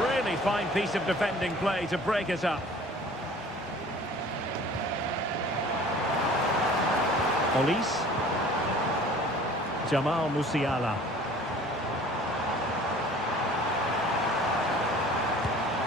Really fine piece of defending play to break it up. Olise. Jamal Musiala.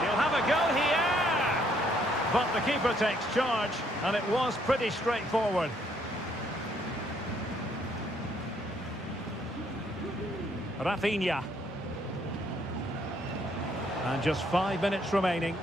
He'll have a go here. But the keeper takes charge, and it was pretty straightforward. Rafinha. And just 5 minutes remaining.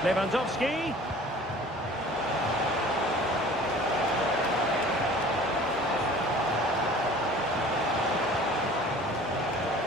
Lewandowski.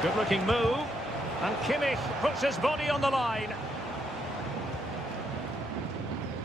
Good-looking move. And Kimmich puts his body on the line.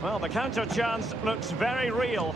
Well, the counter chance looks very real.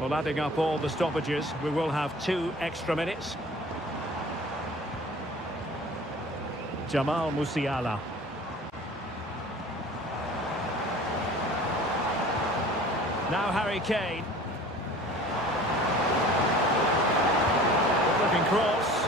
Well, adding up all the stoppages, we will have 2 extra minutes. Jamal Musiala. Now Harry Kane. Looking cross.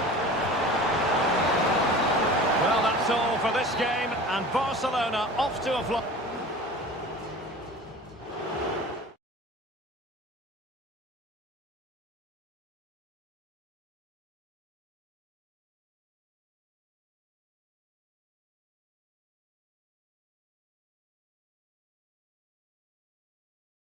Well, that's all for this game, and Barcelona off to a flop.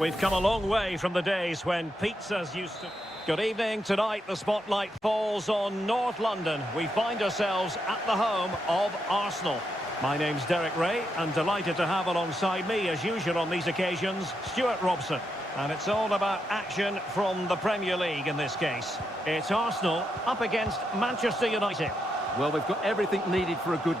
We've come a long way from the days when pizzas used to... Good evening. Tonight the spotlight falls on North London. We find ourselves at the home of Arsenal. My name's Derek Ray, and delighted to have alongside me, as usual on these occasions, Stuart Robson. And it's all about action from the Premier League in this case. It's Arsenal up against Manchester United. Well, we've got everything needed for a good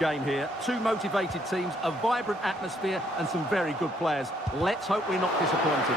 game here. Two motivated teams, a vibrant atmosphere, and some very good players. Let's hope we're not disappointed.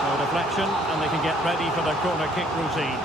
So deflection, and they can get ready for their corner kick routine.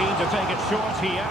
Keen to take it short here.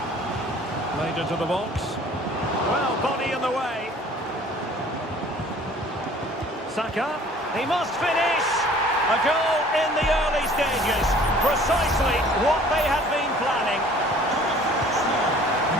Laid into the box. Well, body in the way. Saka, he must finish! A goal in the early stages. Precisely what they had been planning.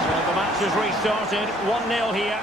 So the match has restarted. 1-0 here.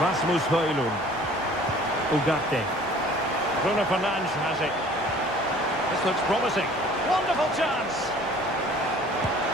Rasmus Højlund. Ugarte. Bruno Fernandes has it. This looks promising. Wonderful chance.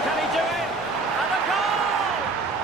Can he do it? And a goal!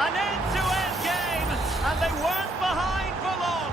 An end-to-end game. And they weren't behind for long.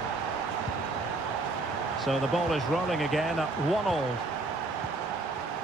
So the ball is rolling again at 1-1.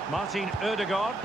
Martin Ødegaard.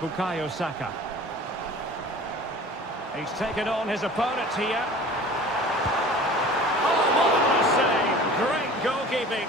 Bukayo Saka. He's taken on his opponent here. Oh, marvellous save. Great goalkeeping.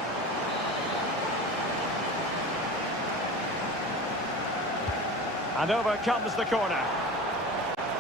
And over comes the corner.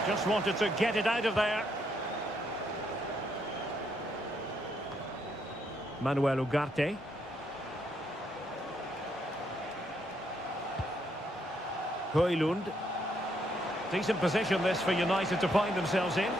Just wanted to get it out of there. Manuel Ugarte. Højlund. Decent position this for United to find themselves in.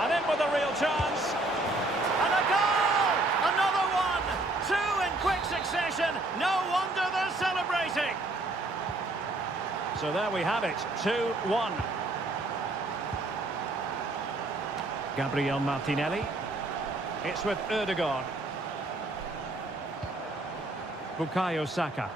And in with a real chance. And a goal! Another one! Two in quick succession. No wonder they're celebrating. So there we have it. 2-1. Gabriel Martinelli. It's with Ødegaard. Bukayo Saka.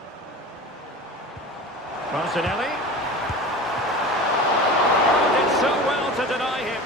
Martinelli. Did so well to deny him.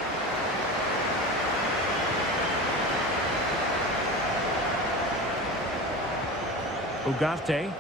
Ugarte.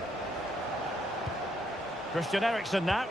Christian Eriksen now.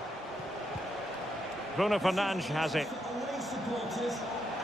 Bruno Fernandes has it.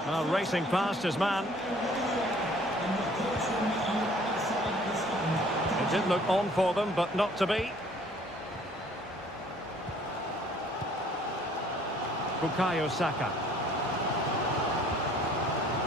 Well, racing past his man. It did look on for them, but not to be. Bukayo Saka.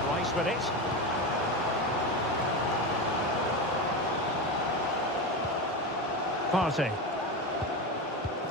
Rice with it. Partey.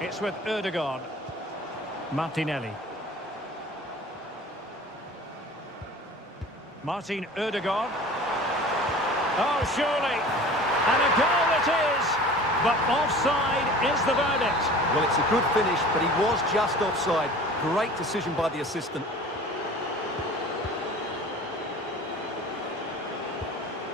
It's with Ødegaard. Martinelli. Martin Ødegaard. Oh, surely. And a goal it is. But offside is the verdict. Well, it's a good finish, but he was just offside. Great decision by the assistant.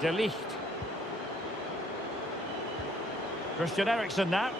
De Ligt. Christian Eriksen now.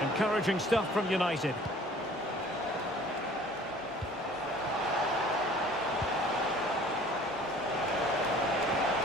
Encouraging stuff from United.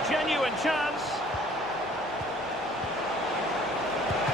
Genuine chance.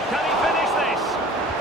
Can he finish this?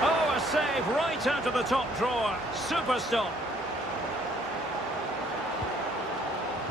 Oh, a save right out of the top drawer. Super stop.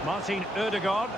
Martin Ødegaard.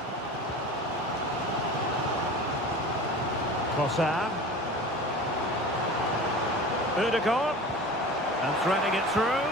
Trossard. Ødegaard. And threading it through.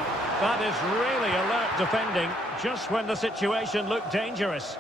That is really alert defending, just when the situation looked dangerous.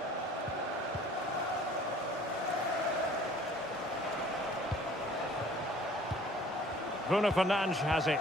Bruno Fernandes has it.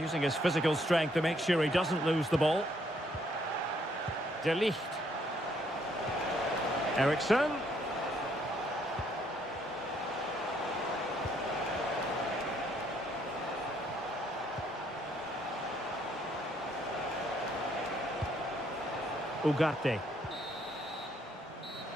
Using his physical strength to make sure he doesn't lose the ball. De Ligt. Eriksen. Ugarte.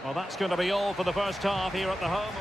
Well, that's going to be all for the first half here at the home.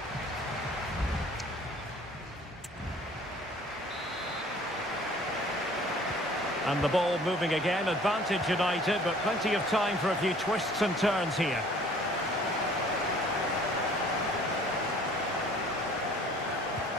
And the ball moving again, advantage United, but plenty of time for a few twists and turns here.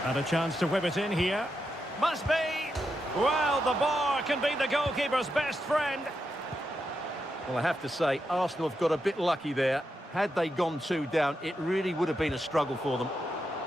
And a chance to whip it in here. Must be! Well, the bar can be the goalkeeper's best friend. Well, I have to say, Arsenal have got a bit lucky there. Had they gone 2 down, it really would have been a struggle for them.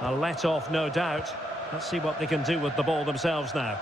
A let-off, no doubt. Let's see what they can do with the ball themselves now.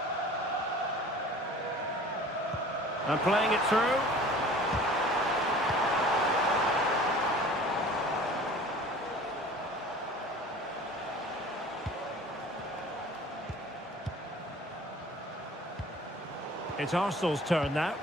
And playing it through. It's Arsenal's turn now.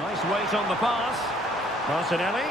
Nice weight on the pass. Martinelli.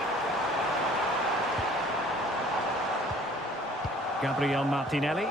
Gabriel Martinelli.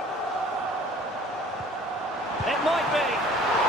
It might be.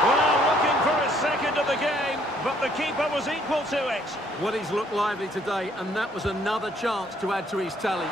Well, looking for a second of the game, but the keeper was equal to it. Well, he's looked lively today, and that was another chance to add to his tally.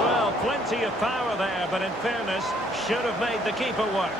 Well, plenty of power there, but in fairness, should have made the keeper work.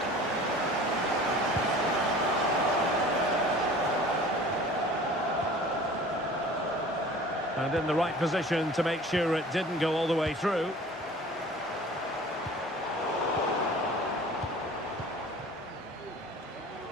And in the right position to make sure it didn't go all the way through.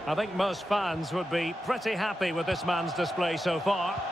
I think most fans would be pretty happy with this man's display so far.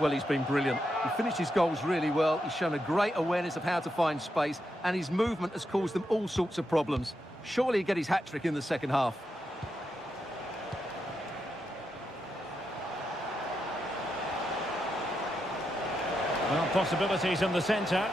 Well, he's been brilliant. He finished his goals really well. He's shown a great awareness of how to find space, and his movement has caused them all sorts of problems. Surely he'll get his hat-trick in the second half. Well, possibilities in the centre.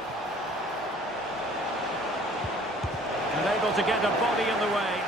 And able to get a body in the way.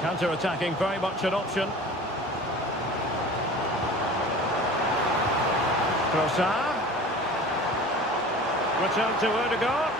Counter-attacking, very much an option. Trossard. Return to Odegaard.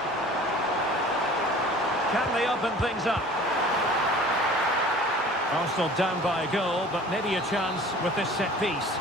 Can they open things up? Arsenal down by a goal, but maybe a chance with this set piece.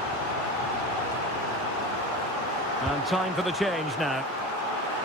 And time for the change now.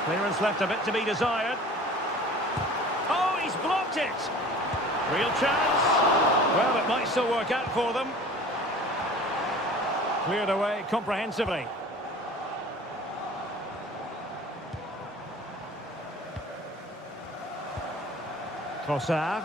Clearance left a bit to be desired. Oh, he's blocked it! Real chance. Well, it might still work out for them. Cleared away comprehensively. Trossard.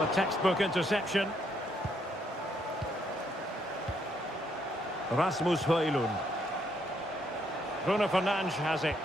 A textbook interception. Rasmus Højlund. Bruno Fernandes has it.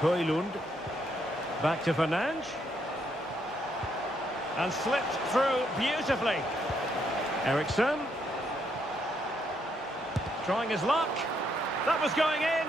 Højlund. Back to Fernandes. And slipped through beautifully. Eriksson. Trying his luck. That was going in.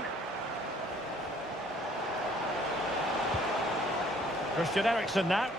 Christian Eriksen now.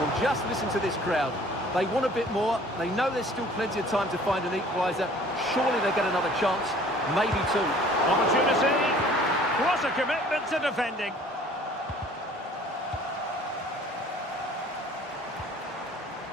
Well, just listen to this crowd. They want a bit more. They know there's still plenty of time to find an equaliser. Surely they'll get another chance. Maybe 2. Opportunity. What a commitment to defending.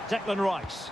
Declan Rice.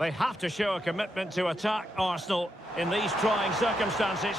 They have to show a commitment to attack Arsenal in these trying circumstances.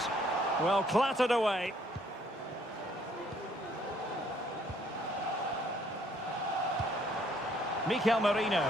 Well, clattered away. Mikel Merino.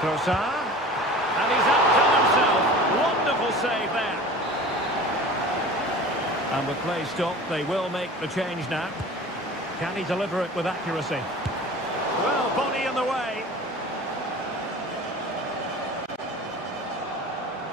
Trossard. And he's outdone himself. Wonderful save there. And with play stopped, they will make the change now. Can he deliver it with accuracy? Well, body in the way.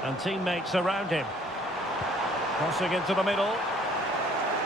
And teammates around him. Crossing into the middle.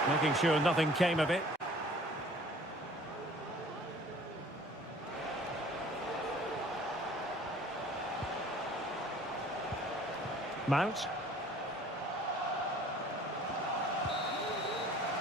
Making sure nothing came of it. Mount.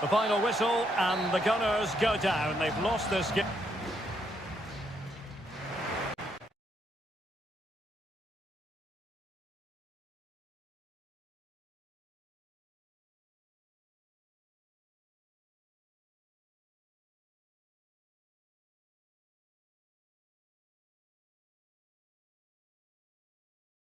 The final whistle, and the Gunners go down. They've lost this game.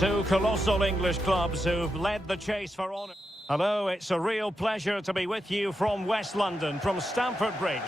Two colossal English clubs who've led the chase for honour. Hello, it's a real pleasure to be with you from West London, from Stamford Bridge.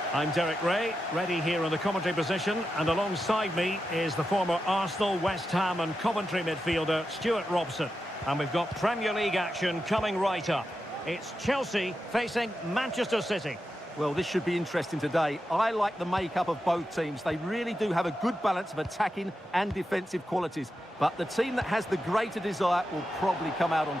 I'm Derek Ray, ready here in the commentary position, and alongside me is the former Arsenal, West Ham and Coventry midfielder Stuart Robson. And we've got Premier League action coming right up. It's Chelsea facing Manchester City. Well, this should be interesting today. I like the makeup of both teams. They really do have a good balance of attacking and defensive qualities. But the team that has the greater desire will probably come out on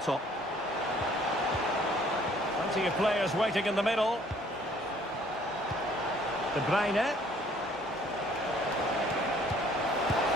top. Plenty of players waiting in the middle. De Bruyne.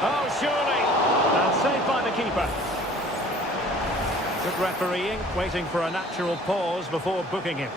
Oh, surely. And saved by the keeper. Good refereeing, waiting for a natural pause before booking him.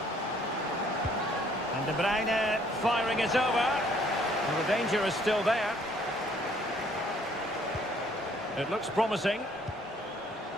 And De Bruyne firing it over. Well, the danger is still there. It looks promising.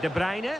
De Bruyne.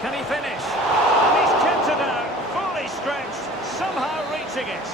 Can he finish? And he's kept it out, fully stretched, somehow reaching it.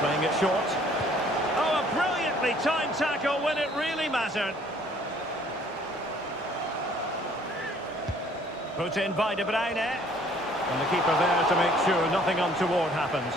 Playing it short. Oh, a brilliantly timed tackle when it really mattered. Put in by De Bruyne. And the keeper there to make sure nothing untoward happens.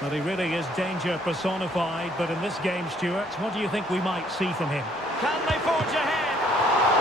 Well, he really is danger personified, but in this game, Stuart, what do you think we might see from him? Can they forge ahead?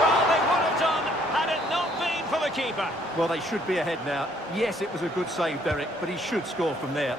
Well, they would have done had it not been for the keeper. Well, they should be ahead now. Yes, it was a good save, Derek, but he should score from there.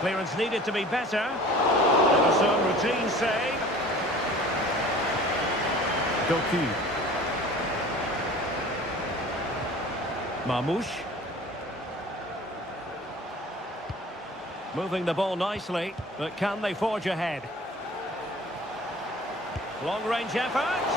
Clearance needed to be better. Emerson, routine save. Doku. Marmouche. Moving the ball nicely, but can they forge ahead? Long-range effort.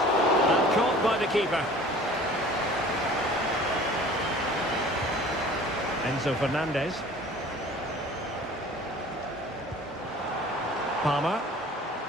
And caught by the keeper. Enzo Fernandez. Palmer.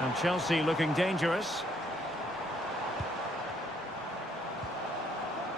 And Chelsea looking dangerous.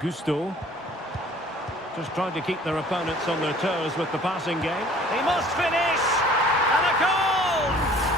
Gusto. Just trying to keep their opponents on their toes with the passing game. He must finish! And a goal!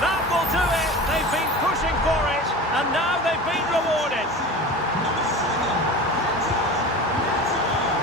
That will do it! They've been pushing for it, and now they've been rewarded.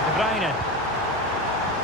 De Bruyne.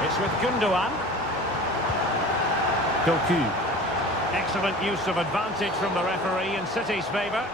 It's with Gundogan. Doku. Excellent use of advantage from the referee in City's favour.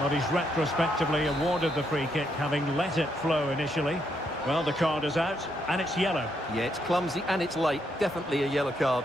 Well, he's retrospectively awarded the free kick, having let it flow initially. Well, the card is out, and it's yellow. Yeah, it's clumsy and it's late. Definitely a yellow card.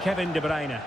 Kevin De Bruyne.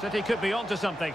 City could be onto something.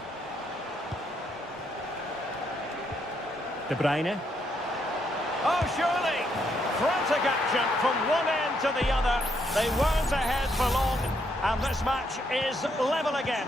De Bruyne. Oh, surely! Frantic action from one end to the other. They weren't ahead for long, and this match is level again.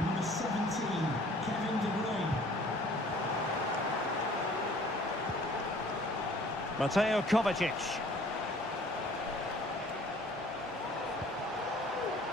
Number 17, Kevin De Bruyne. Mateo Kovacic.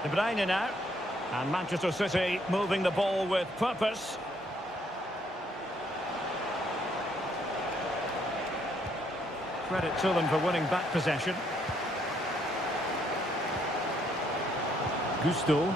De Bruyne now. And Manchester City moving the ball with purpose. Credit to them for winning back possession. Gusto.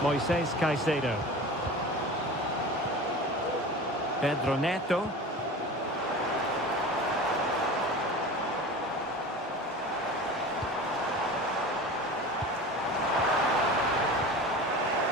Moises Caicedo. Pedro Neto.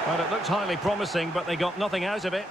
Well, it looked highly promising, but they got nothing out of it.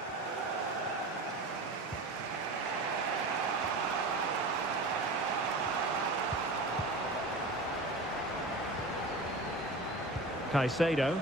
Caicedo.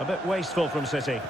A bit wasteful from City.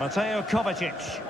Mateo Kovacic.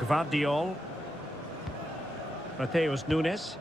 Gvardiol. Mateus Nunes.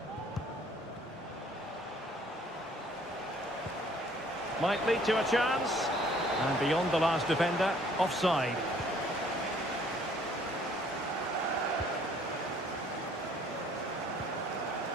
Might lead to a chance. And beyond the last defender, offside.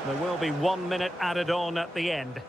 There will be 1 minute added on at the end.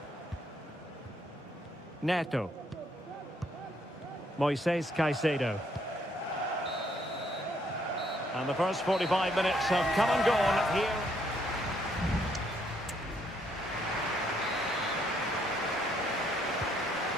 Neto. Moises Caicedo. And the first 45 minutes have come and gone here.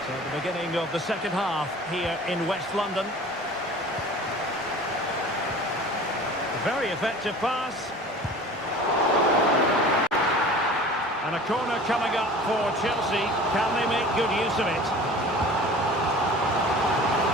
So the beginning of the second half here in West London. Very effective pass. And a corner coming up for Chelsea. Can they make good use of it?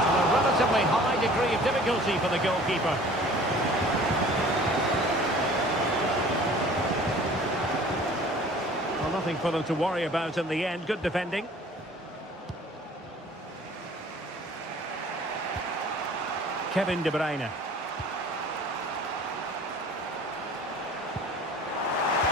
And a relatively high degree of difficulty for the goalkeeper. Well, nothing for them to worry about in the end. Good defending. Kevin De Bruyne.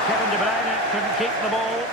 Kevin De Bruyne couldn't keep the ball.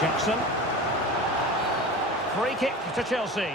Jackson. Free kick to Chelsea.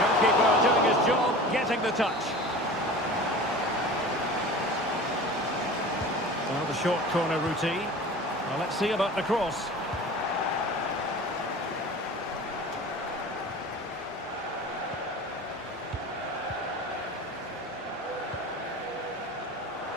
Goalkeeper doing his job, getting the touch. Well, the short corner routine. Well, let's see about the cross.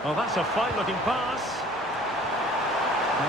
Oh, that's a fine-looking pass.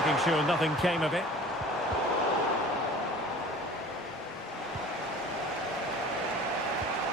Making sure nothing came of it.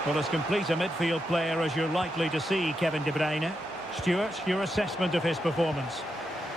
Well, as complete a midfield player as you're likely to see, Kevin De Bruyne. Stuart, your assessment of his performance?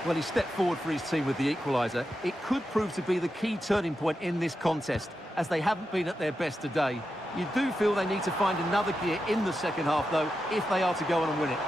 Well, he stepped forward for his team with the equaliser. It could prove to be the key turning point in this contest, as they haven't been at their best today. You do feel they need to find another gear in the second half, though, if they are to go on and win it.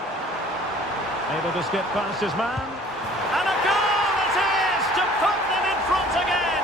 Able to skip past his man. And a goal it is to put them in front again.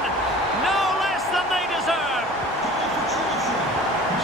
No less than they deserve.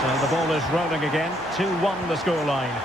So the ball is rolling again. 2-1 the scoreline.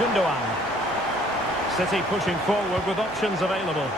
Gundogan. City pushing forward with options available,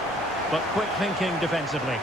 but quick thinking defensively.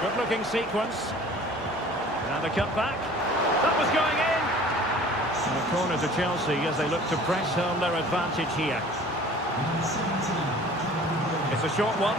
Good looking sequence. And the cutback. That was going in. And a corner to Chelsea as they look to press home their advantage here. It's a short one.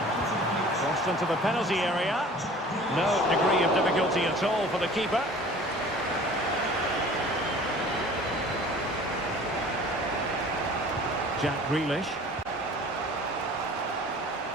Crossed into the penalty area. No degree of difficulty at all for the keeper. Jack Grealish.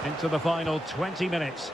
Into the final 20 minutes.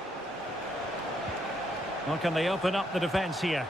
Well, can they open up the defence here?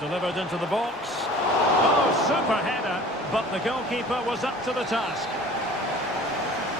Delivered into the box. Oh, super header, but the goalkeeper was up to the task.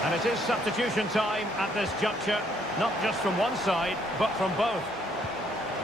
And it is substitution time at this juncture, not just from one side, but from both.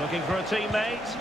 Looking for a teammate.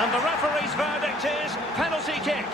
And the referee's verdict is penalty kick.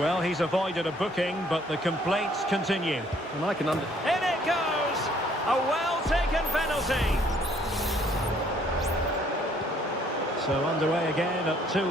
Well, he's avoided a booking, but the complaints continue. And I can In it goes! A well-taken penalty. So underway again at 2-2.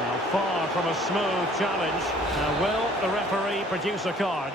Now far from a smooth challenge. Now will the referee produce a card?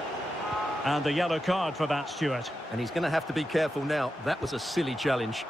And a yellow card for that, Stuart. And he's going to have to be careful now. That was a silly challenge.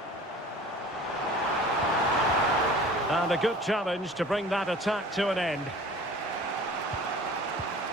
And a good challenge to bring that attack to an end.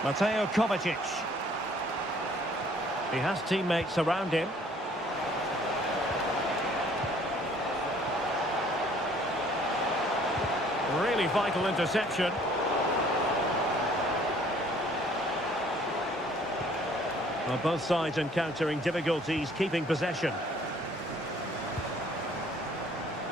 Mateo Kovacic. He has teammates around him. Really vital interception. Well, both sides encountering difficulties keeping possession.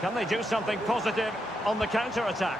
Can they do something positive on the counter-attack?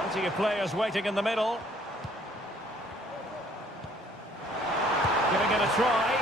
Plenty of players waiting in the middle. Giving it a try.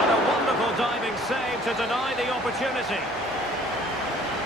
And a wonderful diving save to deny the opportunity.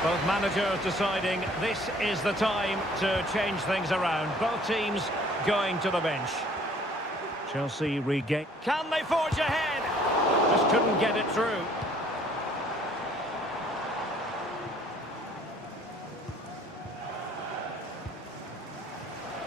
Both managers deciding this is the time to change things around. Both teams going to the bench. Chelsea regain. Can they forge ahead? Just couldn't get it through.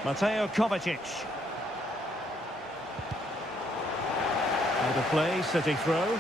Mateo Kovacic. Out of play, City throw.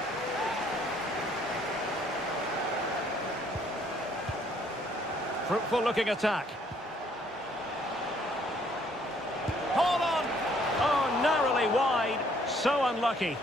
Fruitful looking attack. Hold on! Oh, narrowly wide. So unlucky.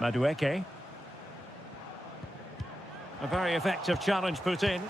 Madueke. A very effective challenge put in.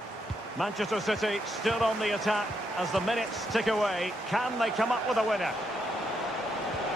Manchester City still on the attack as the minutes tick away. Can they come up with a winner?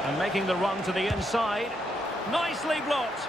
And making the run to the inside. Nicely blocked.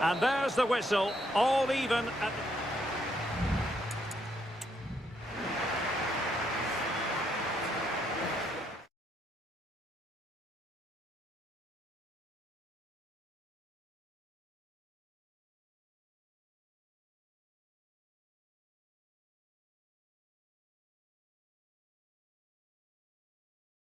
And there's the whistle. All even at...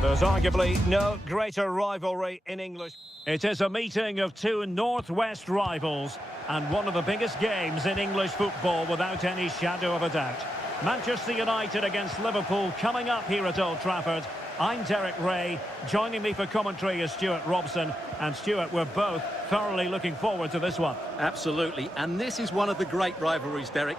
There's arguably no greater rivalry in English. It is a meeting of two northwest rivals and one of the biggest games in English football without any shadow of a doubt. Manchester United against Liverpool coming up here at Old Trafford. I'm Derek Ray. Joining me for commentary is Stuart Robson. And Stuart, we're both thoroughly looking forward to this one. Absolutely, and this is one of the great rivalries, Derek,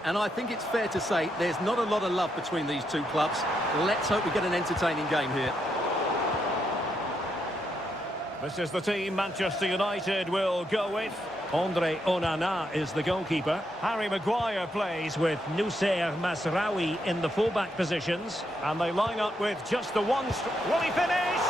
and I think it's fair to say there's not a lot of love between these two clubs. Let's hope we get an entertaining game here. This is the team Manchester United will go with. Andre Onana is the goalkeeper. Harry Maguire plays with Noussair Mazraoui in the fullback positions. And they line up with just the one... Will he finish?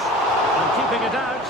And keeping it out.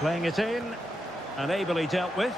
Playing it in. And ably dealt with.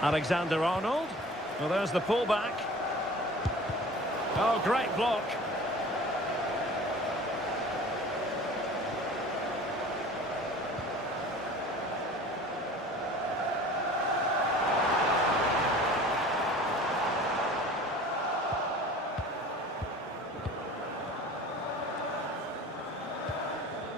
Alexander-Arnold. Well, there's the pullback. Oh, great block.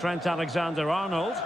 Trent Alexander-Arnold.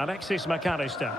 Alexis McAllister.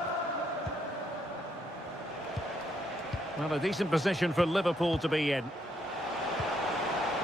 Well, a decent position for Liverpool to be in.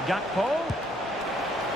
Gakpo.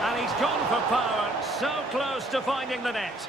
And he's gone for power. So close to finding the net.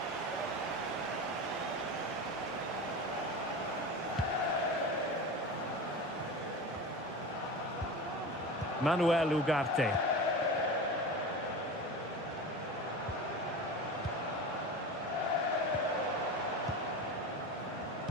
Manuel Ugarte.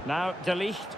Now, De Ligt.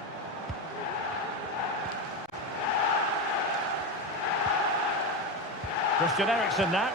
Christian Eriksen now.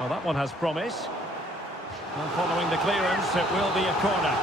Well, that one has promise. And following the clearance, it will be a corner.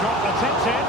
Shot attempted.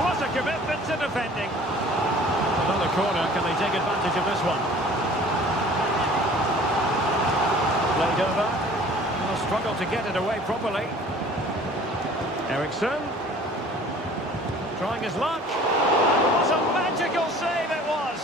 What a commitment to defending. Another corner. Can they take advantage of this one? Played over. Well, struggled to get it away properly. Eriksen. Trying his luck. What a magical save it was.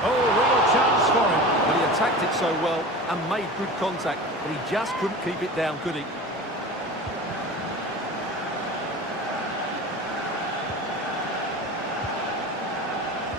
Oh, real chance for him. But he attacked it so well and made good contact, but he just couldn't keep it down, could he?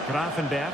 Grafenberg.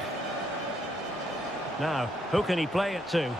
Now, who can he play it to?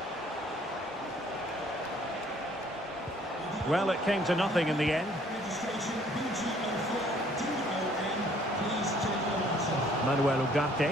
Well, it came to nothing in the end. Registration BG04DON. Please take your answer. Manuel Ugarte.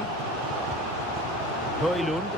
Højlund.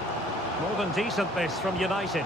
More than decent this from United.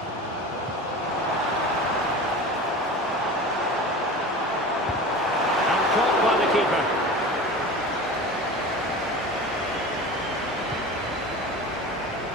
And caught by the keeper.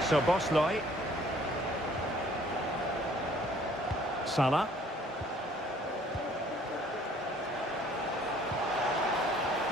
So Bosley. Salah.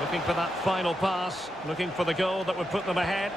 Looking for that final pass, looking for the goal that would put them ahead.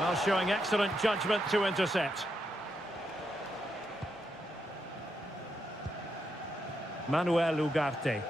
Well, showing excellent judgment to intercept. Manuel Ugarte.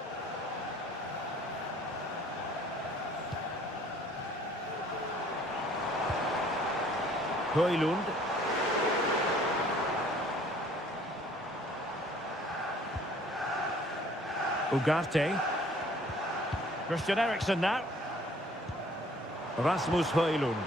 Højlund. Ugarte. Christian Eriksen now. Rasmus Højlund.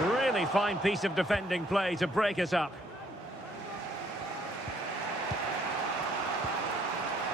Really fine piece of defending play to break us up.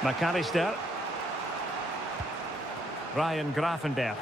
McAllister. Ryan Grafenberg.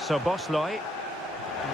So Bosley.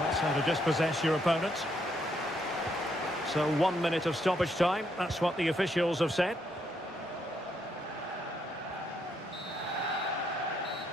That's how to dispossess your opponent. So 1 minute of stoppage time. That's what the officials have said.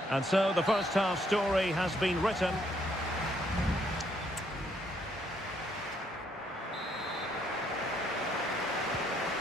And so the first half story has been written.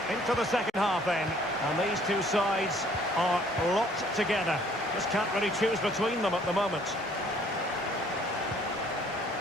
Into the second half then, and these two sides are locked together. Just can't really choose between them at the moment.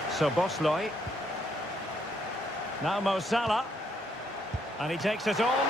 So Bosley. Now Mo Salah. And he takes it on,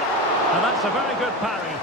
and that's a very good parry.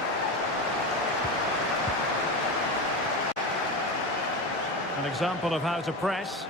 An example of how to press.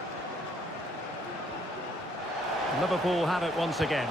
Liverpool have it once again.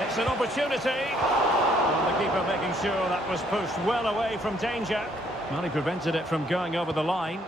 It's an opportunity. And the keeper making sure that was pushed well away from danger. Well, he prevented it from going over the line.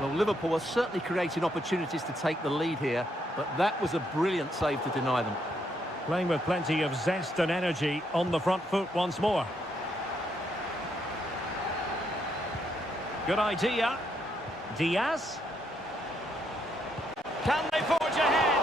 Well, Liverpool are certainly creating opportunities to take the lead here, but that was a brilliant save to deny them. Playing with plenty of zest and energy on the front foot once more. Good idea. Diaz. Can they forge ahead?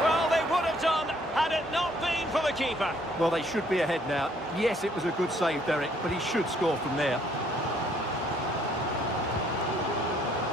Well, they would have done had it not been for the keeper. Well, they should be ahead now. Yes, it was a good save, Derek, but he should score from there.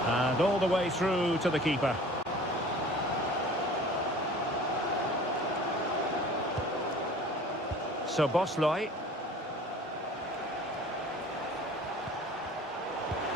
And all the way through to the keeper. So Bosley.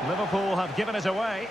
Liverpool have given it away.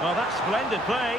Oh, that's splendid play.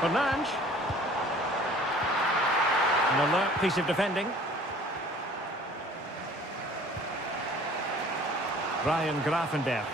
Fernandes. An alert piece of defending. Ryan Grafenberg.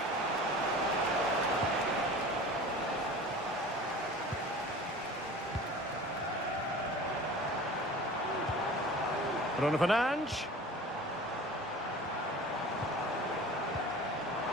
Bruno Fernandes.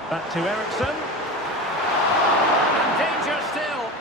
Back to Eriksen. And danger still.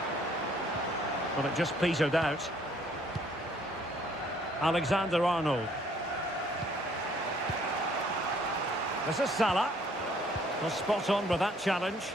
Well, it just petered out. Alexander-Arnold. This is Salah. Well, spot on with that challenge.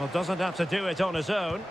Well, doesn't have to do it on his own.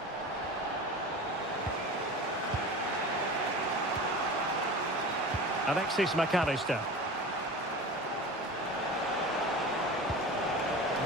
Alexis McAllister.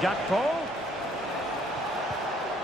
Gakpo.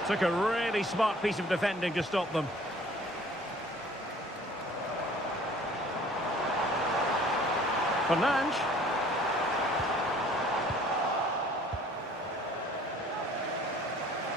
Took a really smart piece of defending to stop them. Fernandes.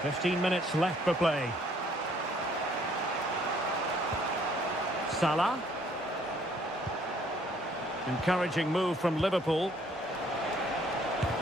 "15 minutes left for play. Salah. Encouraging move from Liverpool.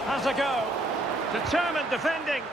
Has a go. Determined defending.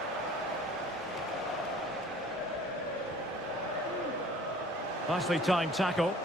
Nicely timed tackle.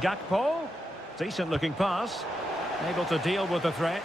Gakpo. Decent looking pass. Able to deal with the threat.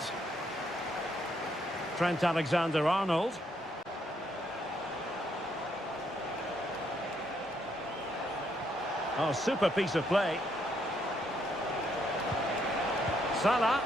Trent Alexander-Arnold. Oh, super piece of play. Salah.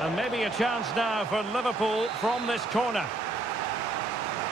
And maybe a chance now for Liverpool from this corner.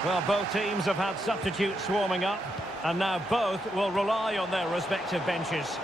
Well, both teams have had substitutes warming up, and now both will rely on their respective benches.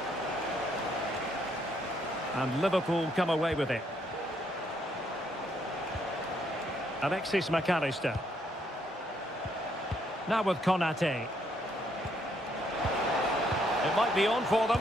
And Liverpool come away with it. Alexis McAllister. Now with Konate. It might be on for them.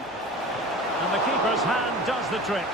And the keeper's hand does the trick.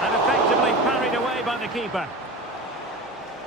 And effectively parried away by the keeper.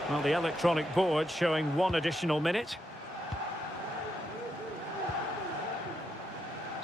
Well, the electronic board showing one additional minute.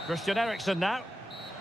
Christian Eriksen now.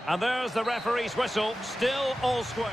And there's the referee's whistle. Still all square.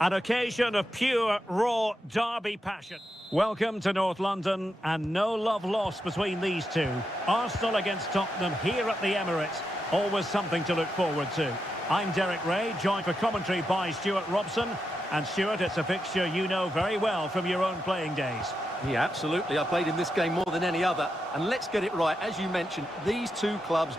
An occasion of pure, raw derby passion. Welcome to North London, and no love lost between these two. Arsenal against Tottenham here at the Emirates. Always something to look forward to. I'm Derek Ray, joined for commentary by Stuart Robson. And Stuart, it's a fixture you know very well from your own playing days. Yeah, absolutely. I played in this game more than any other. And let's get it right. As you mentioned, these two clubs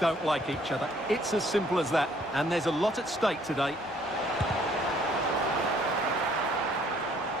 don't like each other. It's as simple as that. And there's a lot at stake today.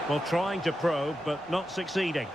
Well, trying to probe, but not succeeding.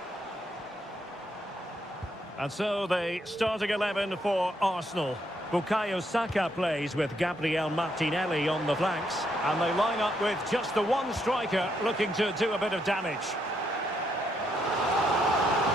And so the starting 11 for Arsenal. Bukayo Saka plays with Gabriel Martinelli on the flanks. And they line up with just the one striker looking to do a bit of damage.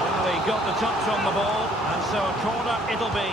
Well, he got the touch on the ball, and so a corner it'll be.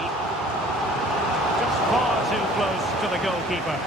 Just far too close to the goalkeeper.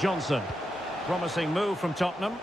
Johnson. Promising move from Tottenham.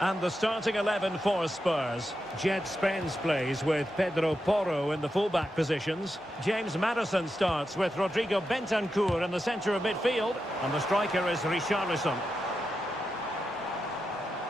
And the starting 11 for Spurs. Jed Spence plays with Pedro Porro in the fullback positions. James Maddison starts with Rodrigo Bentancur in the centre of midfield. And the striker is Richarlison.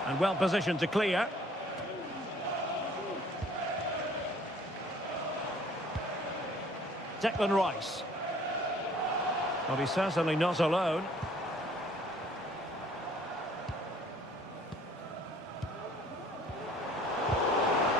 And well positioned to clear. Declan Rice. Well, he's certainly not alone.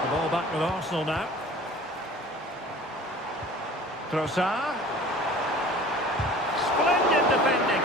The ball back with Arsenal now. Trossard. Splendid defending.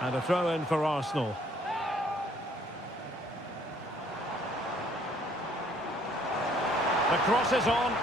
And a throw-in for Arsenal. The cross is on.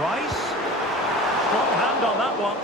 Rice. Strong hand on that one.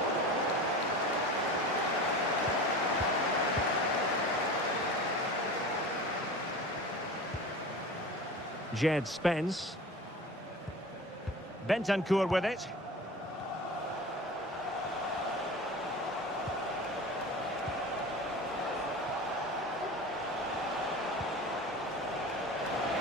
Jed Spence. Bentancur with it.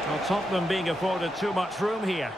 Well, Tottenham being afforded too much room here.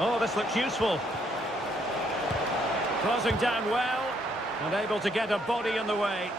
Oh, this looks useful. Closing down well and able to get a body in the way.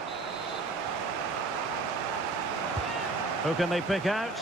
Who can they pick out?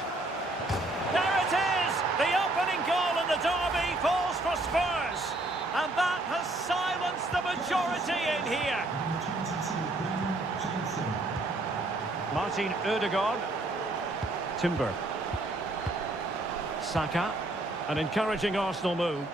There it is! The opening goal in the derby falls for Spurs. And that has silenced the majority in here. Martin Ødegaard. Timber. Saka. An encouraging Arsenal move.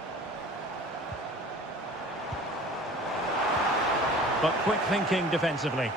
But quick thinking defensively.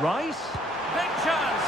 Rice. Big chance.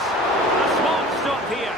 A smart stop here.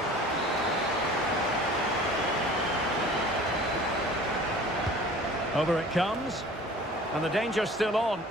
Over it comes. And the danger's still on.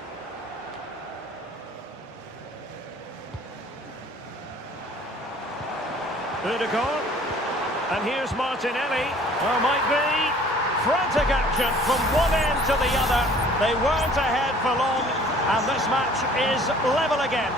Ødegaard. And here's Martinelli. Oh, might be. Frantic action from one end to the other. They weren't ahead for long. And this match is level again.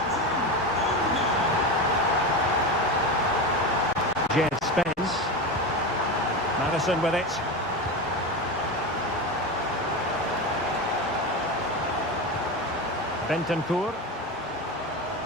Jed Spence. Maddison with it. Bentancur.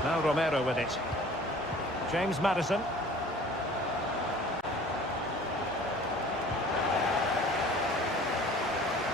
Now Romero with it. James Maddison.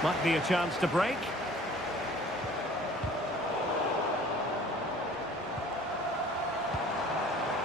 Might be a chance to break.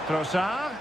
Trossard.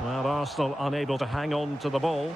Well, Arsenal unable to hang on to the ball.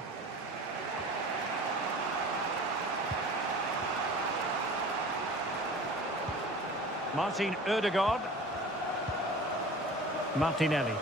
Martin Ødegaard. Martinelli.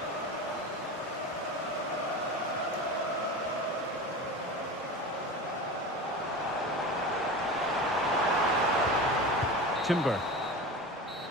Timber.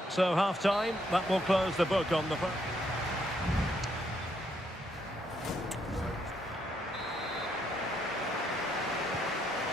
So half-time, that will close the book on the first.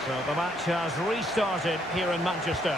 So the match has restarted here in Manchester.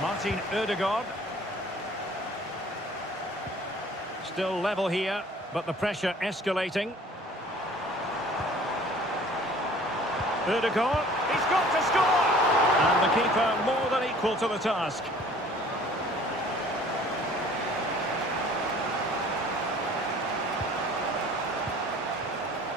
Martin Ødegaard. Still level here, but the pressure escalating. Ødegaard, he's got to score! And the keeper more than equal to the task.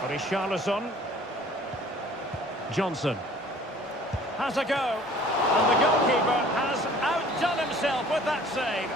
Richarlison. Johnson. Has a go. And the goalkeeper has outdone himself with that save.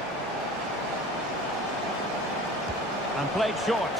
And played short.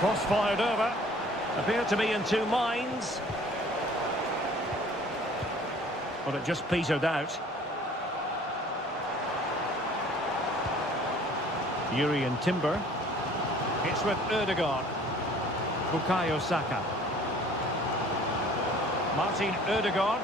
Cross fired over. Appeared to be in two minds. But it just petered out. Yuri and Timber. It's with Ødegaard. Bukayo Saka. Martin Ødegaard.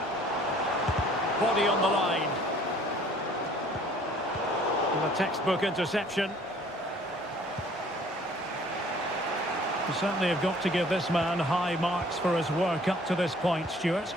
Body on the line. And a textbook interception. You certainly have got to give this man high marks for his work up to this point, Stuart.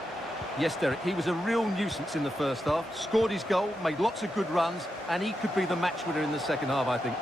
Yes, Derek, he was a real nuisance in the first half. Scored his goal, made lots of good runs, and he could be the match winner in the second half, I think.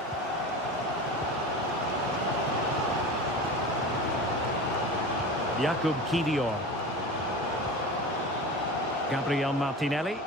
Jakub Kivior. Gabriel Martinelli.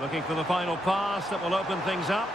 Looking for the final pass that will open things up.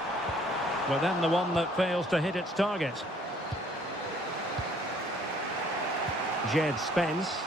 But then the one that fails to hit its target. Jed Spence.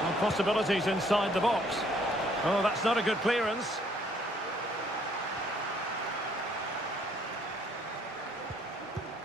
Well, possibilities inside the box. Oh, that's not a good clearance.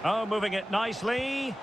Oh, moving it nicely.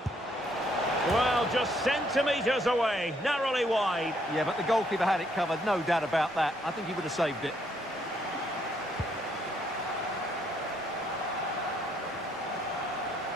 Well, just centimetres away, narrowly wide. Yeah, but the goalkeeper had it covered, no doubt about that. I think he would have saved it.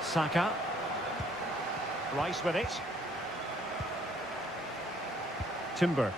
Saka. Rice with it. Timber.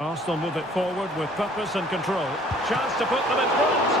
Arsenal move it forward with purpose and control. Chance to put them in front.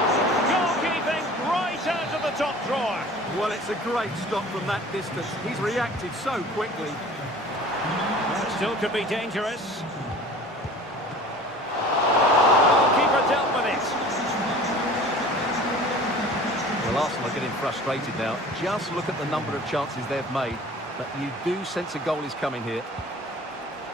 Goalkeeping right out of the top drawer. Well, it's a great stop from that distance. He's reacted so quickly. It still could be dangerous. Keeper dealt with it. Well, Arsenal are getting frustrated now. Just look at the number of chances they've made. But you do sense a goal is coming here.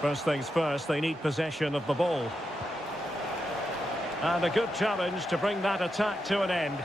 First things first, they need possession of the ball. And a good challenge to bring that attack to an end.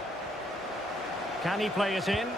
Can he play it in? And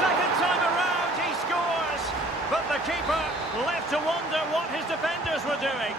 second time around, he scores! But the keeper left to wonder what his defenders were doing.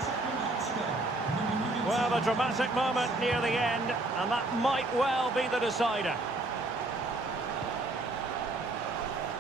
Well, a dramatic moment near the end, and that might well be the decider.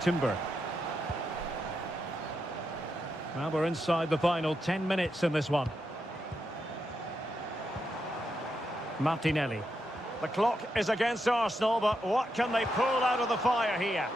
Timber. Well, we're inside the final 10 minutes in this one. Martinelli. The clock is against Arsenal, but what can they pull out of the fire here?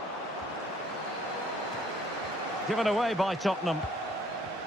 Given away by Tottenham.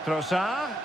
Trossard.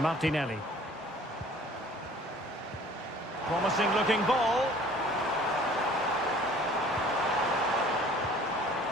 Martinelli. Promising looking ball.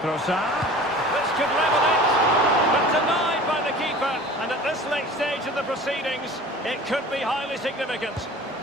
Trossard. This could level it, but denied by the keeper. And at this late stage of the proceedings, it could be highly significant.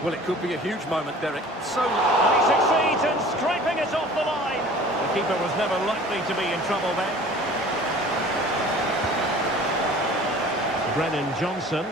Well, it could be a huge moment, Derek. So... And he succeeds in scraping it off the line. The keeper was never likely to be in trouble then. Brennan Johnson.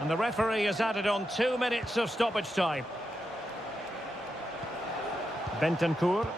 And the referee has added on 2 minutes of stoppage time. Bentancur.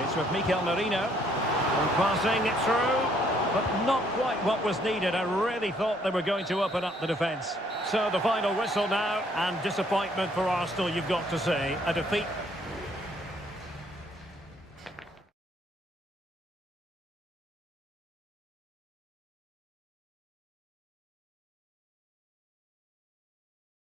It's with Mikel Merino. And passing it through, but not quite what was needed. I really thought they were going to open up the defence. So the final whistle now, and disappointment for Arsenal, you've got to say. A defeat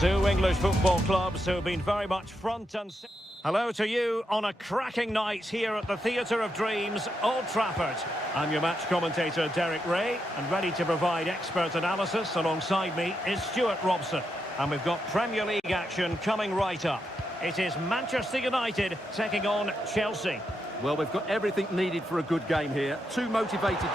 Two English football clubs who've been very much front and... Hello to you on a cracking night here at the Theatre of Dreams, Old Trafford. I'm your match commentator, Derek Ray, and ready to provide expert analysis alongside me is Stuart Robson. And we've got Premier League action coming right up. It is Manchester United taking on Chelsea. Well, we've got everything needed for a good game here. Two motivated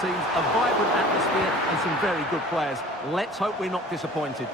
teams, a vibrant atmosphere, and some very good players. Let's hope we're not disappointed.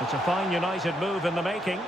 It's a fine United move in the making.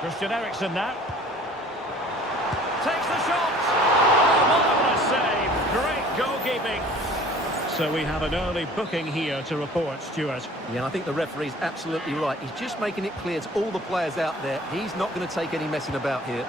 Christian Eriksen now. Takes the shot. Oh, marvellous save. Great goalkeeping. So we have an early booking here to report, Stuart. Yeah, I think the referee's absolutely right. He's just making it clear to all the players out there, he's not going to take any messing about here.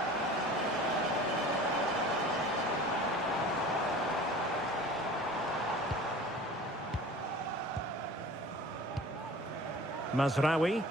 Mazraoui.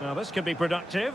Now this could be productive.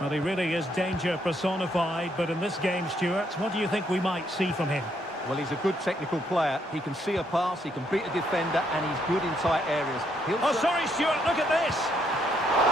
Well, he really is danger personified, but in this game, Stuart, what do you think we might see from him? Well, he's a good technical player. He can see a pass, he can beat a defender, and he's good in tight areas. Oh, sorry, Stuart, look at this!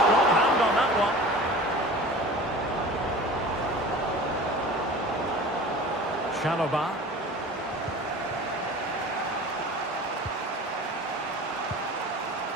Strong hand on that one. Chalobah.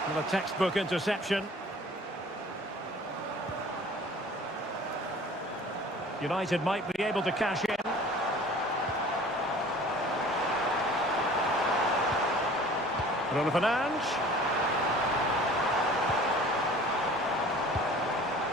Well, a textbook interception. United might be able to cash in. Bruno Fernandes.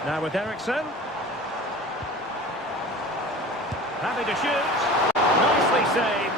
Now with Eriksen. Happy to shoot. Nicely saved.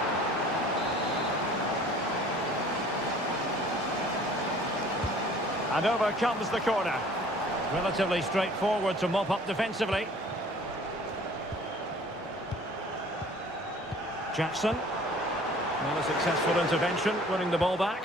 And over comes the corner. Relatively straightforward to mop up defensively. Jackson. Well, a successful intervention, winning the ball back.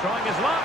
Trying his luck.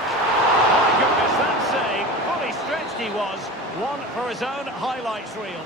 My goodness, that save. Fully stretched he was. One for his own highlights reel.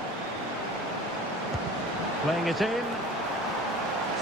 Playing it in.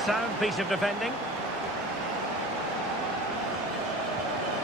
Sound piece of defending.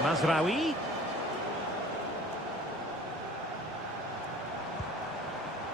Mazraoui.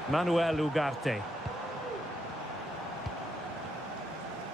Manuel Ugarte.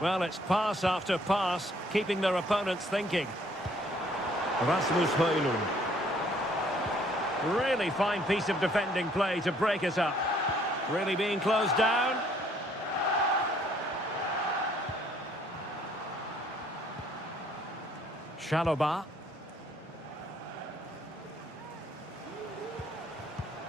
Well, it's pass after pass, keeping their opponents thinking. Rasmus Højlund. Really fine piece of defending play to break it up. Really being closed down. Chalobah.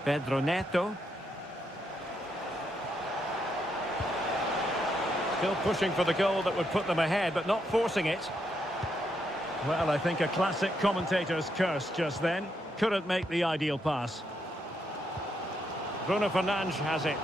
Pedro Neto. Still pushing for the goal that would put them ahead, but not forcing it. Well, I think a classic commentator's curse just then. Couldn't make the ideal pass. Bruno Fernandes has it.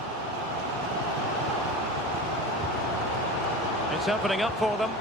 It's opening up for them.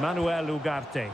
Manuel Ugarte.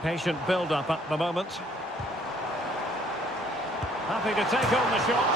Patient build-up at the moment. Happy to take on the shot.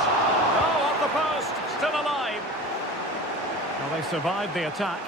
Oh, off the post. Still alive. Well, they survived the attack.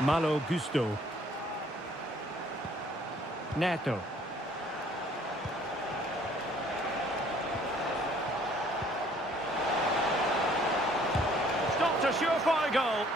Malo Gusto. Neto. Stopped a surefire goal.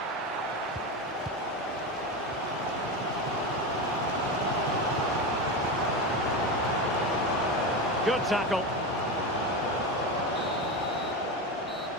Good tackle.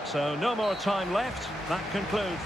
So no more time left. That concludes.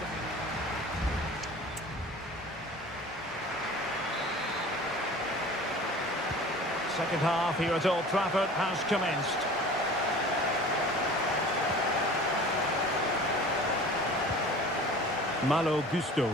Second half here at Old Trafford has commenced. Malo Gusto.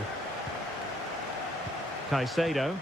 Caicedo.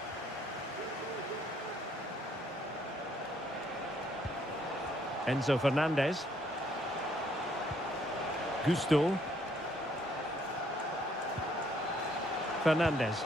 Enzo Fernandez. Fernandez.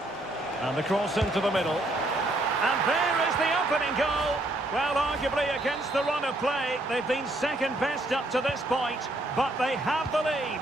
And the cross into the middle. And there is the opening goal. Well, arguably against the run of play, they've been second best up to this point, but they have the lead.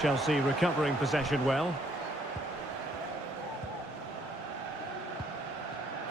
Chelsea recovering possession well.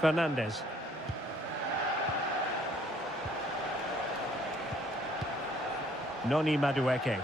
Fernandez. Noni Madueke.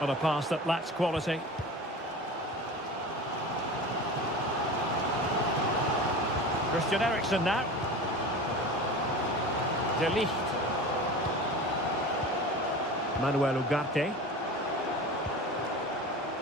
On a pass that lacks quality. Christian Eriksen now. De Ligt. Manuel Ugarte.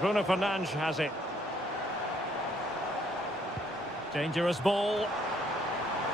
Bruno Fernandes has it. Dangerous ball.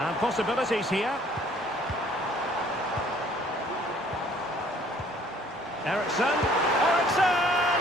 And possibilities here. Eriksen. Eriksen!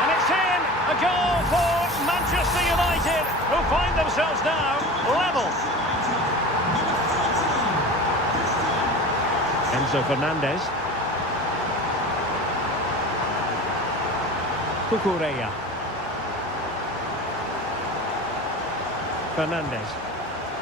And it's in! A goal for Manchester United, who find themselves now level. Enzo Fernandez. Cucurella. Fernandez.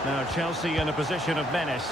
Now Chelsea in a position of menace.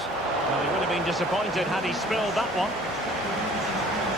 Well, he would have been disappointed had he spilled that one.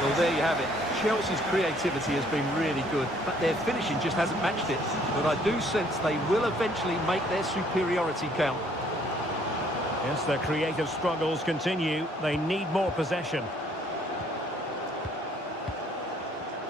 Well, there you have it. Chelsea's creativity has been really good, but their finishing just hasn't matched it. But I do sense they will eventually make their superiority count. Yes, their creative struggles continue. They need more possession.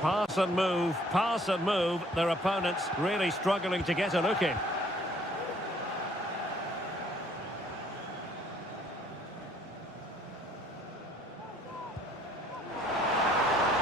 Pass and move, pass and move. Their opponents really struggling to get a look in.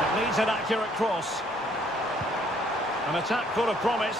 It needs an accurate cross. An attack full of promise.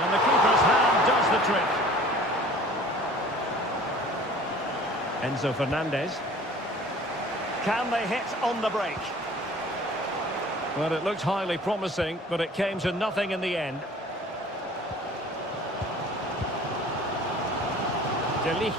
And the keeper's hand does the trick. Enzo Fernandez. Can they hit on the break? Well, it looked highly promising, but it came to nothing in the end. De Ligt.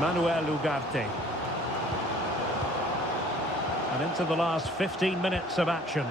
Manuel Ugarte. And into the last 15 minutes of action.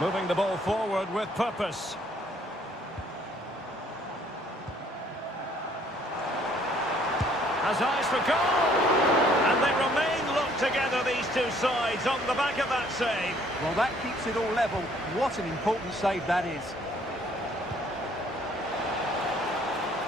Moving the ball forward with purpose. Has eyes for goal! And they remain locked together, these two sides, on the back of that save. Well, that keeps it all level. What an important save that is.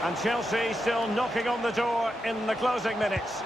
And Chelsea still knocking on the door in the closing minutes.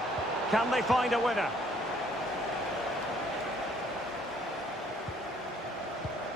Can they find a winner?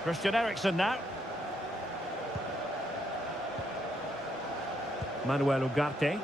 Christian Eriksen now. Manuel Ugarte.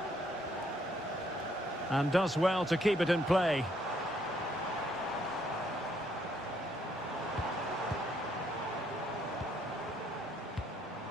And does well to keep it in play.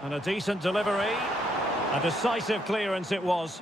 And a decent delivery. A decisive clearance it was.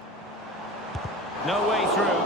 No way through.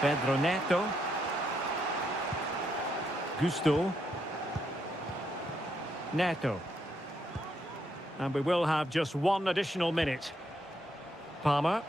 Pedro Neto. Gusto. Neto. And we will have just one additional minute. Palmer.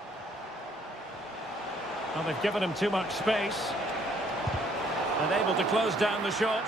Well, they've given him too much space. And able to close down the shot.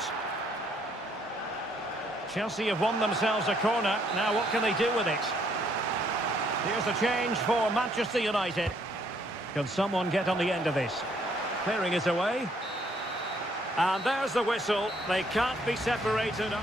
Chelsea have won themselves a corner. Now what can they do with it? Here's a change for Manchester United. Can someone get on the end of this? Clearing it away. And there's the whistle. They can't be separated.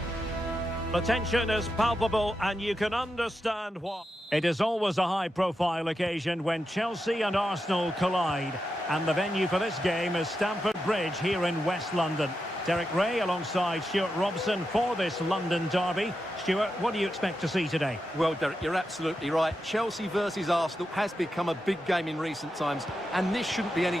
The tension is palpable and you can understand why. It is always a high-profile occasion when Chelsea and Arsenal collide. And the venue for this game is Stamford Bridge here in West London. Derek Ray alongside Stuart Robson for this London derby. Stuart, what do you expect to see today? Well, Derek, you're absolutely right. Chelsea versus Arsenal has become a big game in recent times, and this shouldn't be any...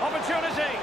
Opportunity!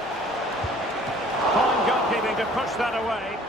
Fine goalkeeping to push that away.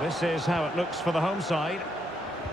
This is how it looks for the home side.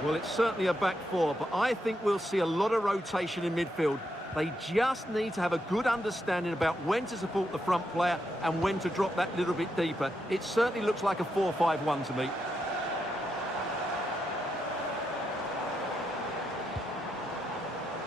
Well, it's certainly a back four, but I think we'll see a lot of rotation in midfield. They just need to have a good understanding about when to support the front player and when to drop that little bit deeper. It certainly looks like a 4-5-1 to me.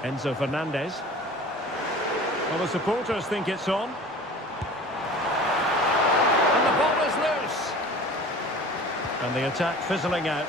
Enzo Fernandez. Well, the supporters think it's on. And the ball is loose. And the attack fizzling out.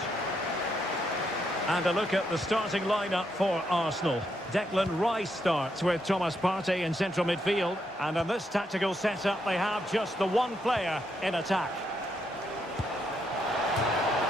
And a look at the starting lineup for Arsenal. Declan Rice starts with Thomas Partey in central midfield. And in this tactical setup, they have just the one player in attack.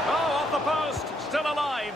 Oh, off the post, still alive.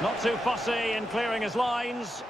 Not too fussy in clearing his lines.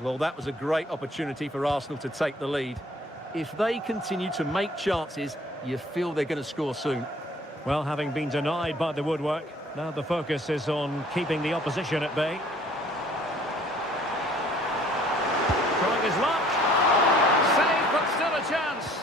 Well, that was a great opportunity for Arsenal to take the lead. If they continue to make chances, you feel they're going to score soon. Well, having been denied by the woodwork, now the focus is on keeping the opposition at bay. Trying his luck. Save, but still a chance.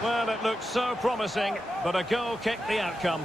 Well, it looks so promising, but a goal kicked the outcome.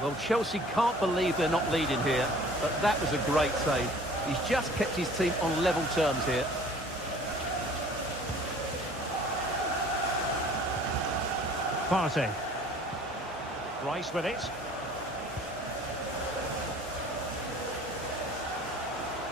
Well, Chelsea can't believe they're not leading here, but that was a great save. He's just kept his team on level terms here. Partey. Rice with it.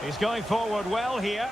He's going forward well here.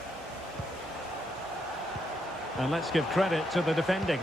And let's give credit to the defending.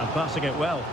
And passing it well.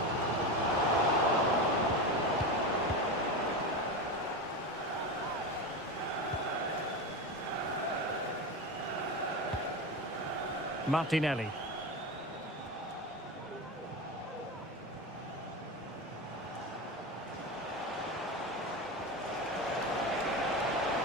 Martinelli.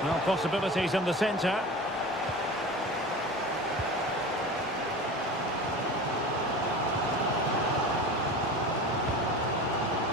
Well, possibilities in the centre.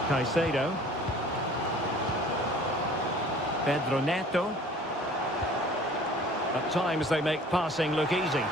Caicedo. Pedro Neto. At times they make passing look easy.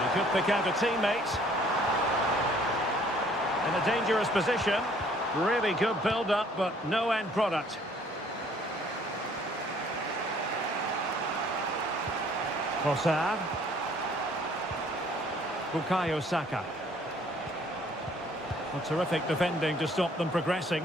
He could pick out a teammate. In a dangerous position. Really good build-up, but no end product. Trossard. Bukayo Saka. A terrific defending to stop them progressing.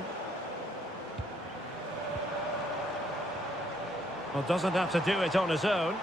Well, doesn't have to do it on his own.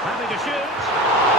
Having to shoot.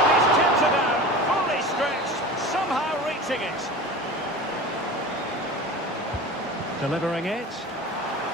He's tipped it out. Fully stretched. Somehow reaching it. Delivering it.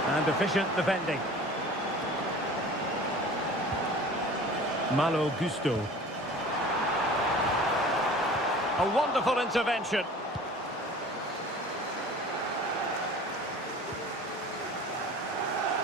And efficient defending. Malo Gusto. A wonderful intervention.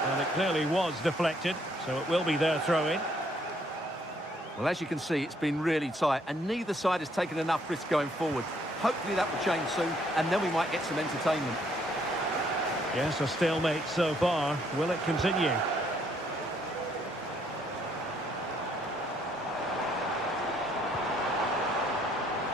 Well, it clearly was deflected, so it will be their throw-in. Well, as you can see, it's been really tight, and neither side has taken enough risk going forward. Hopefully that will change soon, and then we might get some entertainment. Yes, a stalemate so far. Will it continue?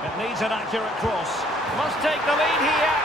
It needs an accurate cross. Must take the lead here.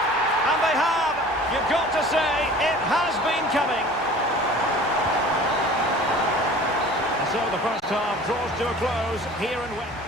And they have. You've got to say, it has been coming. And so the first half draws to a close here in West.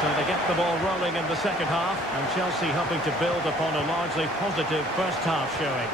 So they get the ball rolling in the second half, and Chelsea hoping to build upon a largely positive first half showing.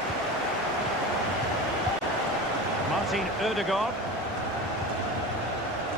Martin Ødegaard.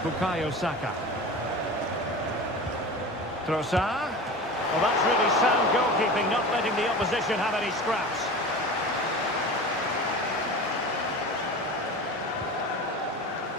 Bukayo Saka. Trossard. Well, that's really sound goalkeeping, not letting the opposition have any scraps.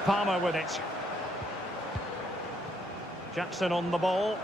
Palmer with it. Jackson on the ball.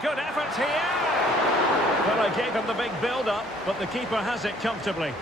Good effort here. Well, I gave him the big build-up, but the keeper has it comfortably.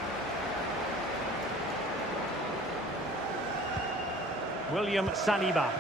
William Saliba.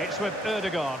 It's with Ødegaard.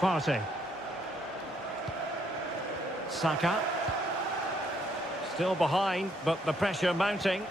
Partey. Saka. Still behind, but the pressure mounting. A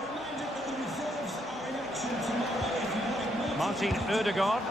reminder that the reserves are in action tomorrow if you like more. Martin Ødegaard. The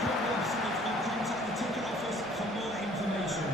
club website and contact the ticket office for more information.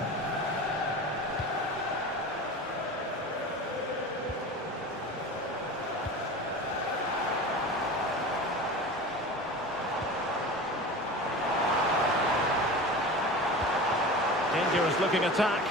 Dangerous looking attack.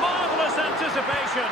Marvellous anticipation.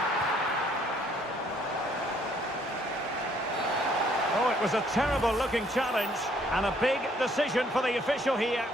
Oh, it was a terrible looking challenge and a big decision for the official here.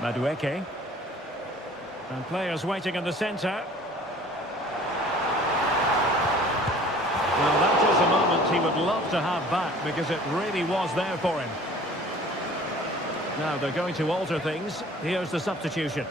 Madueke. And players waiting in the centre. Well, that is a moment he would love to have back because it really was there for him. Now they're going to alter things. Here's the substitution.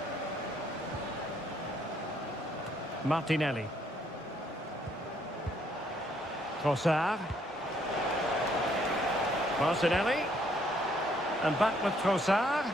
Martinelli. Trossard. Martinelli. And back with Trossard.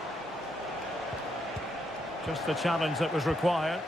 Just the challenge that was required.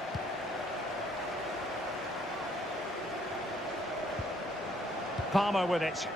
Palmer with it.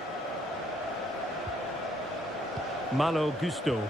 Malo Gusto.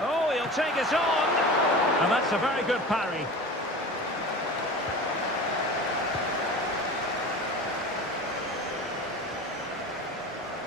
Oh, he'll take it on. And that's a very good parry.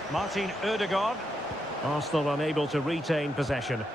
Martin Ødegaard. Arsenal unable to retain possession.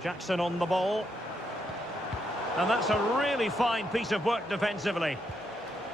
Jackson on the ball. And that's a really fine piece of work defensively.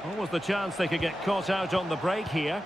What was the chance they could get caught out on the break here?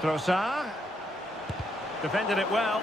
Trossard. Defended it well.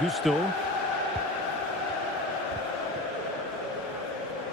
Gusto.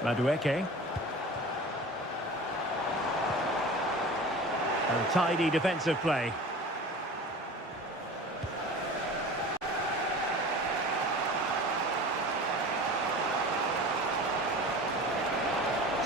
Madueke. And tidy defensive play.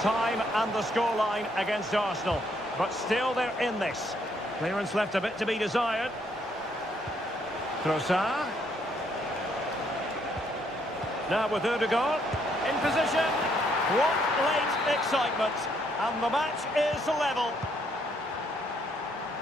Time and the scoreline against Arsenal, but still they're in this. Clearance left a bit to be desired. Trossard. Now with Ødegaard in position. What late excitement, and the match is level.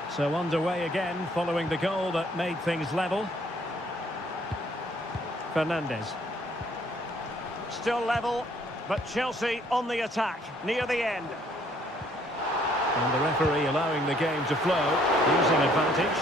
So underway again following the goal that made things level. Fernandes. Still level, but Chelsea on the attack near the end. And the referee allowing the game to flow, using advantage.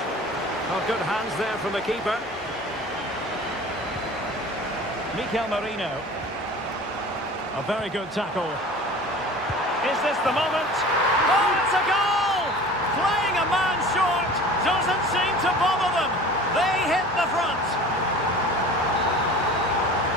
Oh, good hands there from the keeper. Mikel Merino. A very good tackle. Is this the moment? Oh, it's a goal! Playing a man short doesn't seem to bother them. They hit the front.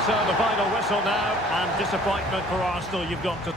So the final whistle now, and disappointment for Arsenal, you've got to...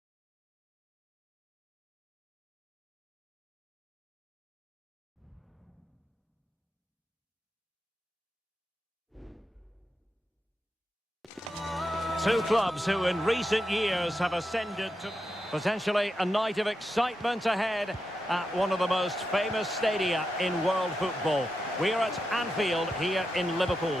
Two clubs who in recent years have ascended to potentially a night of excitement ahead at one of the most famous stadia in world football. We're at Anfield here in Liverpool.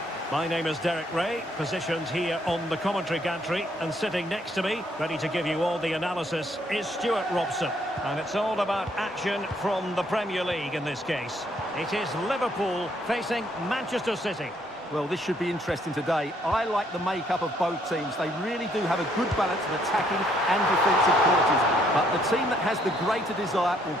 My name is Derek Ray, positioned here on the commentary gantry, and sitting next to me, ready to give you all the analysis, is Stuart Robson. And it's all about action from the Premier League in this case. It is Liverpool facing Manchester City. Well, this should be interesting today. I like the makeup of both teams. They really do have a good balance of attacking and defensive qualities. But the team that has the greater desire will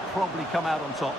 probably come out on top.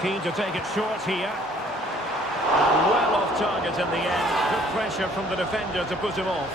Keen to take it short here. And well off target in the end. Good pressure from the defender to put him off.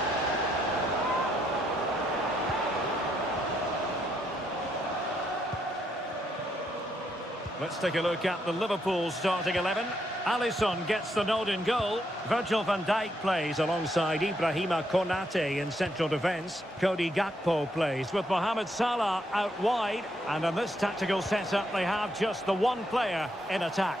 Let's take a look at the Liverpool starting 11. Alisson gets the nod in goal. Virgil van Dijk plays alongside Ibrahima Konate in central defence. Cody Gakpo plays with Mohamed Salah out wide. And in this tactical setup, they have just the one player in attack.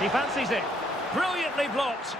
He fancies it. Brilliantly blocked.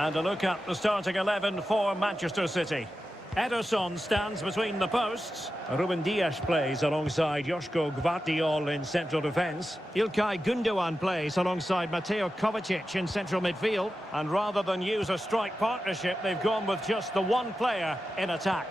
And a look at the starting 11 for Manchester City. Ederson stands between the posts. Ruben Dias plays alongside Joško Gvardiol in central defence. Ilkay Gundogan plays alongside Mateo Kovacic in central midfield. And rather than use a strike partnership, they've gone with just the one player in attack.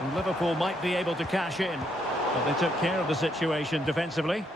And Liverpool might be able to cash in, but they took care of the situation defensively.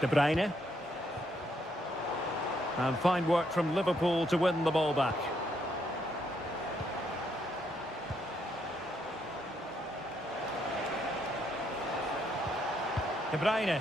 De Bruyne. And fine work from Liverpool to win the ball back. De Bruyne.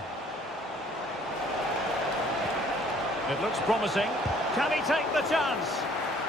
It looks promising. Can he take the chance?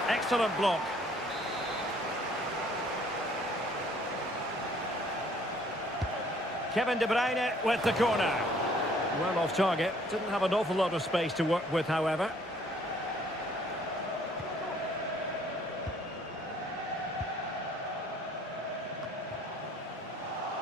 Excellent block. Kevin De Bruyne with the corner. Well off target. Didn't have an awful lot of space to work with, however.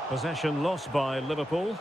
Possession lost by Liverpool.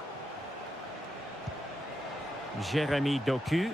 Jeremy Doku.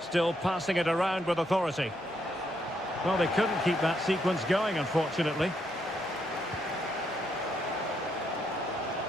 Still passing it around with authority. Well, they couldn't keep that sequence going, unfortunately.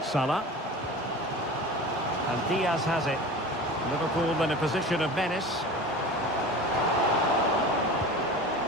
Salah. And Diaz has it. Liverpool in a position of menace.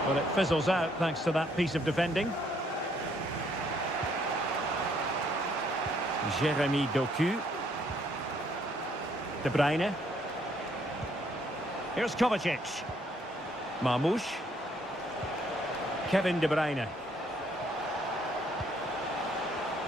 But it fizzles out thanks to that piece of defending. Jeremy Doku. De Bruyne. Here's Kovacic. Marmoush. Kevin De Bruyne.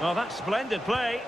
Well, that's splendid play.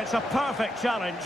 It's a perfect challenge.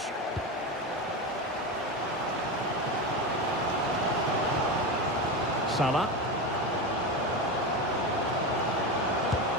Salah.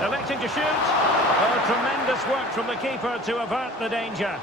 Electing to shoot. Oh, tremendous work from the keeper to avert the danger.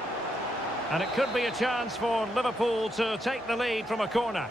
And it could be a chance for Liverpool to take the lead from a corner.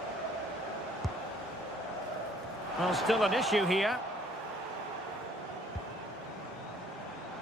Well, still an issue here.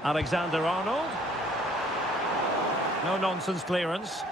Alexander-Arnold. No-nonsense clearance.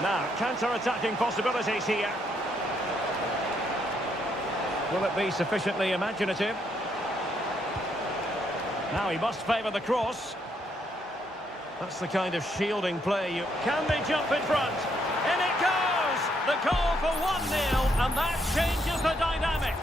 Now, counter-attacking possibilities here. Will it be sufficiently imaginative? Now he must favour the cross. That's the kind of shielding play. Can they jump in front? In it goes! The goal for 1-0, and that changes the dynamic.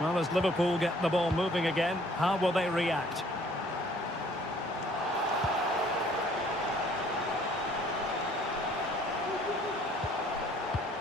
Well, as Liverpool get the ball moving again, how will they react?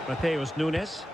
Mateus Nunes.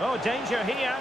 Oh, danger here.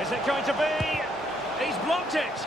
Is it going to be? He's blocked it.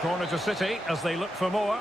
Corner to City as they look for more.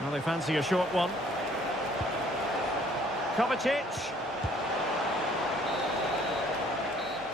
Well, they fancy a short one. Kovacic.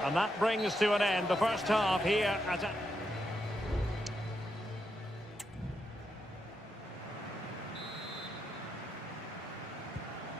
And that brings to an end the first half here at...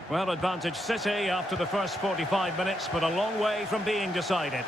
Well, advantage City after the first 45 minutes, but a long way from being decided.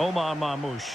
Omar Marmoush.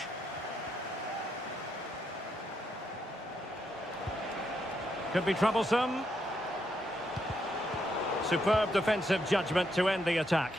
Could be troublesome. Superb defensive judgment to end the attack.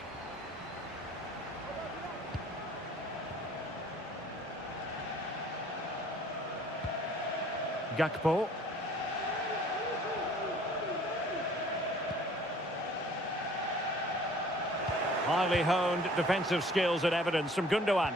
Gakpo. Highly honed defensive skills and evidence from Gundogan.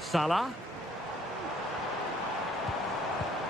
Salah.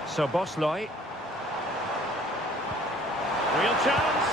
Szoboszlai. Real chance.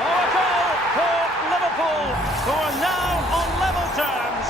Oh, a goal for Liverpool, who are now on level terms.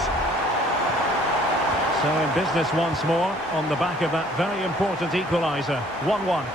So in business once more, on the back of that very important equaliser. 1-1.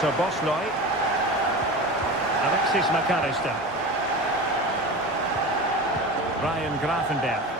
Szoboszlai. Alexis McAllister. Ryan Gravenberch.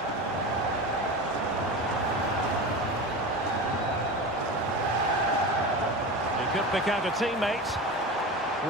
He could pick out a teammate.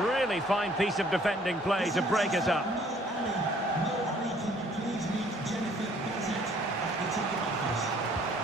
Really fine piece of defending play to break it up.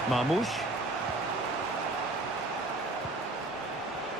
Marmoush.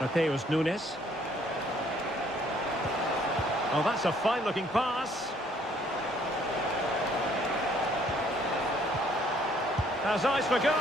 Mateus Nunes. Oh, that's a fine-looking pass. Has eyes for goal.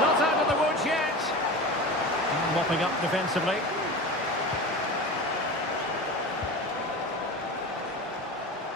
Not out of the woods yet. Mopping up defensively.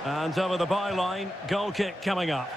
And over the byline, goal kick coming up.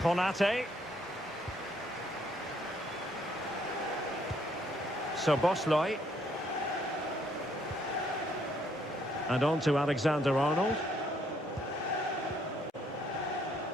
Konate. Szoboszlai. And on to Alexander-Arnold.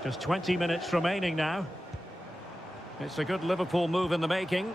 Just 20 minutes remaining now. It's a good Liverpool move in the making.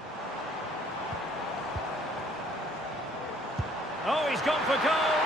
Oh, he's gone for goal!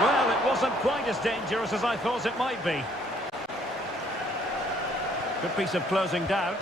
Well, it wasn't quite as dangerous as I thought it might be. Good piece of closing down.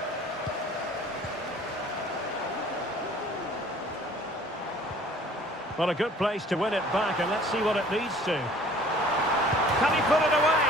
Well, a good place to win it back, and let's see what it leads to. Can he put it away?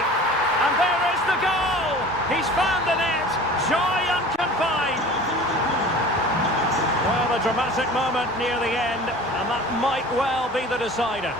And there is the goal! He's found the net! Joy unconfined! Well, a dramatic moment near the end, and that might well be the decider.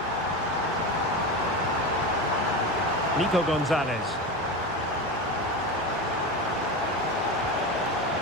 Nico Gonzalez.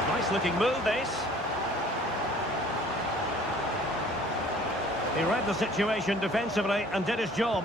Nice looking move, this. He read the situation defensively and did his job.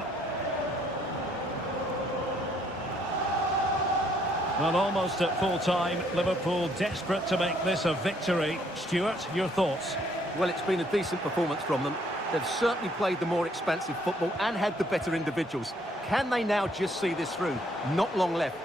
Well, almost at full time, Liverpool desperate to make this a victory. Stuart, your thoughts? Well, it's been a decent performance from them. They've certainly played the more expansive football and had the better individuals. Can they now just see this through? Not long left.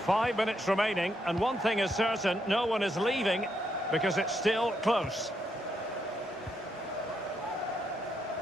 5 minutes remaining, and one thing is certain, no one is leaving because it's still close.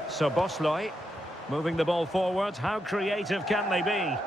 Szoboszlai. Moving the ball forward, how creative can they be?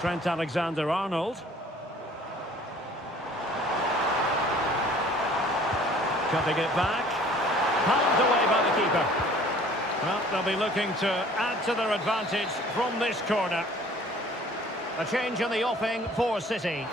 Trent Alexander-Arnold. Cutting it back. Palmed away by the keeper. Well, they'll be looking to add to their advantage from this corner. A change in the offing for City.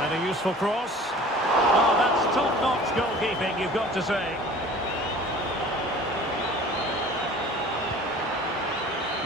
And a useful cross. Oh, that's top-notch goalkeeping, you've got to say.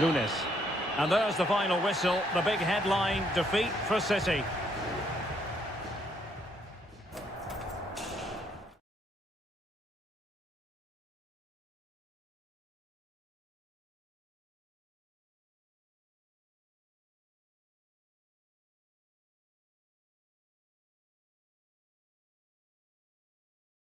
Nunes. And there's the final whistle, the big headline, defeat for City.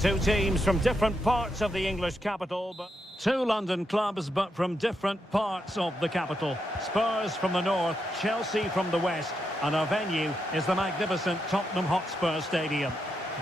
Two teams from different parts of the English capital, but two London clubs, but from different parts of the capital. Spurs from the north, Chelsea from the west, and our venue is the magnificent Tottenham Hotspur Stadium.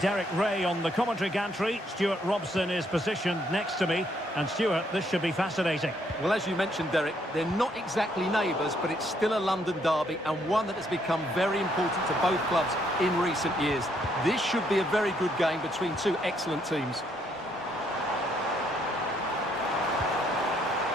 Derek Ray on the commentary gantry. Stuart Robson is positioned next to me. And Stuart, this should be fascinating. Well, as you mentioned, Derek, they're not exactly neighbours, but it's still a London derby and one that has become very important to both clubs in recent years. This should be a very good game between two excellent teams.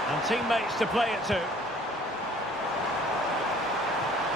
And teammates to play it to.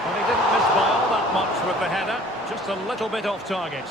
Well, he didn't miss by all that much with the header. Just a little bit off target.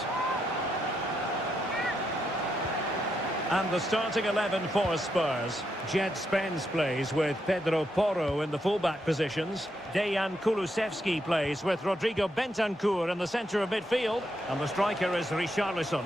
And the starting 11 for Spurs. Jed Spence plays with Pedro Porro in the fullback positions. Dejan Kulusevski plays with Rodrigo Bentancur in the centre of midfield. And the striker is Richarlison.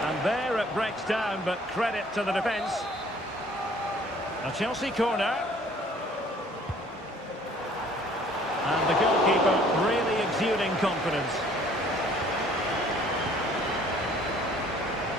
And there it breaks down, but credit to the defence. A Chelsea corner. And the goalkeeper really exuding confidence.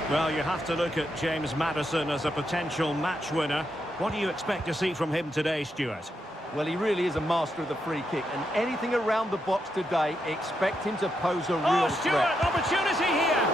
Well, you have to look at James Maddison as a potential match winner. What do you expect to see from him today, Stuart? Well, he really is a master of the free kick, and anything around the box today, expect him to pose a real Stuart, threat. opportunity here!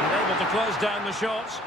And able to close down the shots.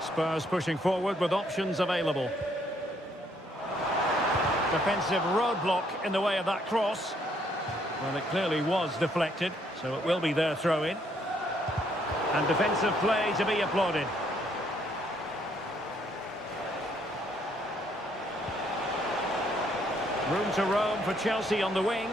Spurs pushing forward with options available. Defensive roadblock in the way of that cross. Well, it clearly was deflected, so it will be their throw-in. And defensive play to be applauded. Room to roam for Chelsea on the wing.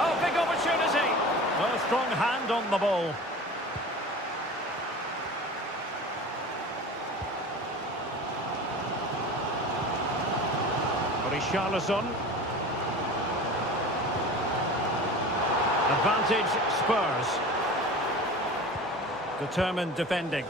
Oh, big opportunity. Well, a strong hand on the ball. Richarlison. Advantage Spurs. Determined defending.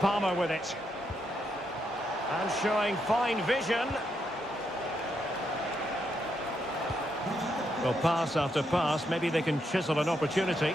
Palmer with it. And showing fine vision. Well, pass after pass. Maybe they can chisel an opportunity.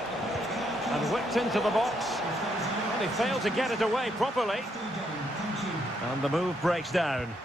And whipped into the box. Well, they failed to get it away properly. And the move breaks down.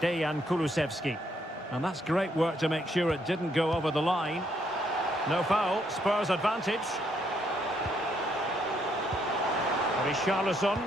Dejan Kulusevski. And that's great work to make sure it didn't go over the line. No foul, Spurs advantage. Richarlison.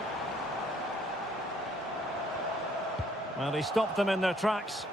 Well, he stopped them in their tracks.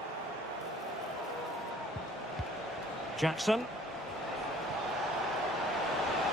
Jackson.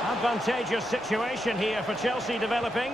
Advantageous situation here for Chelsea developing.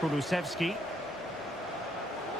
Kulusevski.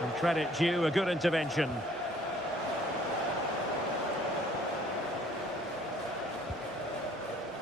And credit due, a good intervention.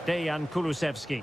Dejan Kulusevski.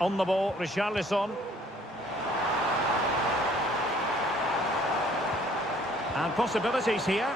On the ball, Richarlison. And possibilities here.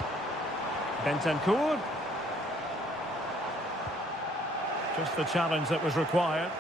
Bentancur. Just the challenge that was required.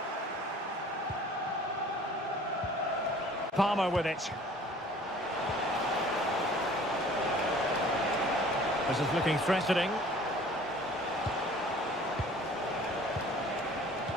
Palmer with it. This is looking threatening.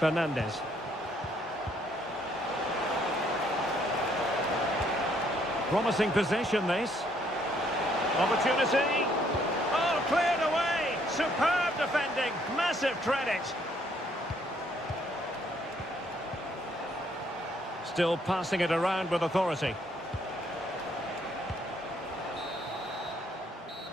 Fernandez. Promising possession, this. Opportunity. Oh, cleared away. Superb defending. Massive credit. Still passing it around with authority.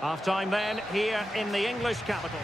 Half-time then, here in the English capital.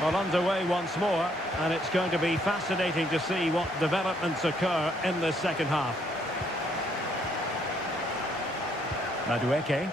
Well, underway once more, and it's going to be fascinating to see what developments occur in the second half. Madueke.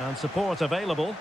And support available.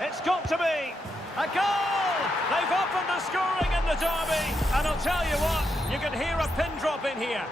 It's got to be! A goal! They've opened the scoring in the derby, and I'll tell you what, you can hear a pin drop in here.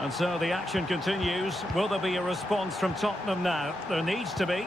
And so the action continues. Will there be a response from Tottenham now? There needs to be.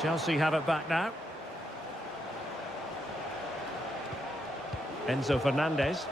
Chelsea have it back now. Enzo Fernandez.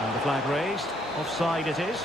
And the flag raised. Offside it is.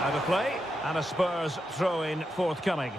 Out of play. And a Spurs throw-in forthcoming.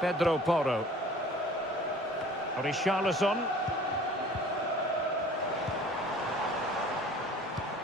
Pedro Porro. Richarlison.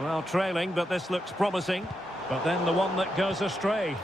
Well, trailing, but this looks promising. But then the one that goes astray.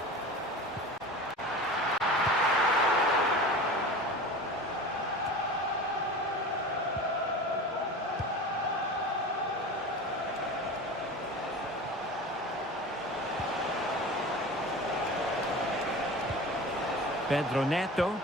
Pedro Neto.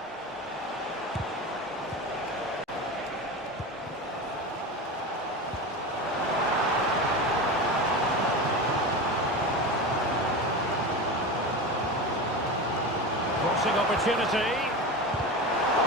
Crossing opportunity.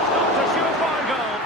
Not a surefire goal.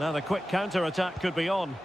Now the quick counter-attack could be on.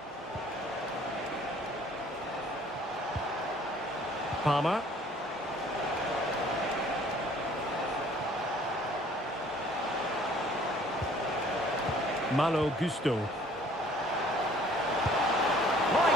Palmer. Malo Gusto. My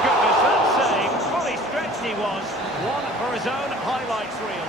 goodness, that save. Fully stretched he was. One for his own highlights reel.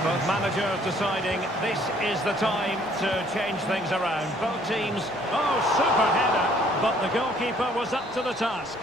Both managers deciding this is the time to change things around. Both teams, super header, but the goalkeeper was up to the task.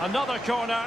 Another corner.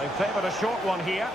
They favoured a short one here.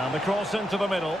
And the cross into the middle.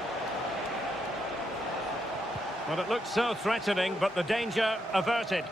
Well, it looked so threatening, but the danger averted.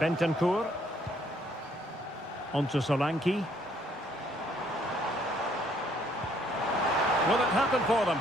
Bentancur. Onto Solanke. Will it happen for them?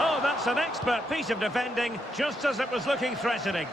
Oh, that's an expert piece of defending, just as it was looking threatening.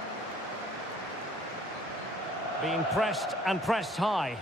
Being pressed and pressed high.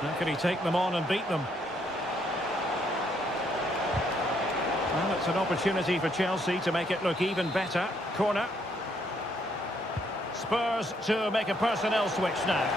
How can he take them on and beat them? Well, it's an opportunity for Chelsea to make it look even better. Corner. Spurs to make a personnel switch now.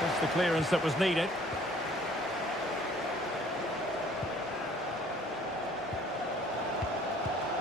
That's the clearance that was needed.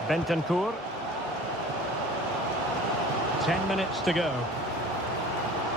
Bentancur. 10 minutes to go.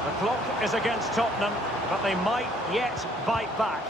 The clock is against Tottenham, but they might yet bite back.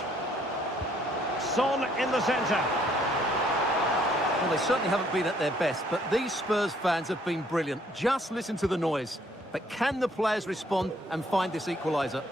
Son in the centre. Well, they certainly haven't been at their best, but these Spurs fans have been brilliant. Just listen to the noise. But can the players respond and find this equaliser?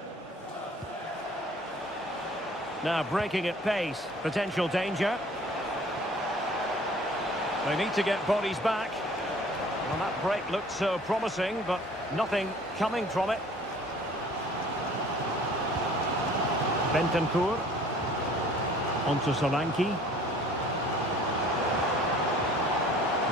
Now breaking at pace. Potential danger. They need to get bodies back. Well, that break looked so promising, but nothing coming from it. Bentancur. Onto Solanke.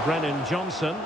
Brennan Johnson.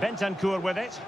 Bentancur with it.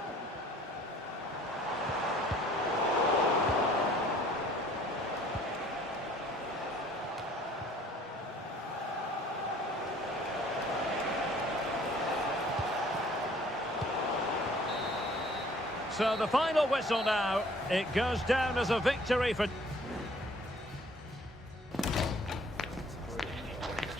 So the final whistle now. It goes down as a victory for...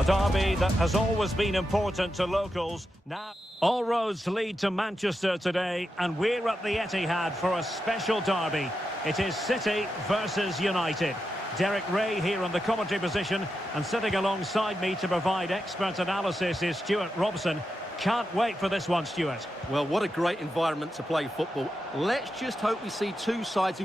A derby that has always been important to locals. Now, all roads lead to Manchester today, and we're at the Etihad for a special derby. It is City versus United. Derek Ray here in the commentary position, and sitting alongside me to provide expert analysis is Stuart Robson. Can't wait for this one, Stuart. Well, what a great environment to play football. Let's just hope we see two sides who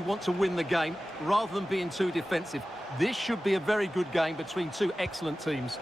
want to win the game rather than being too defensive. This should be a very good game between two excellent teams.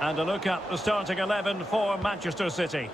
And a look at the starting 11 for Manchester City.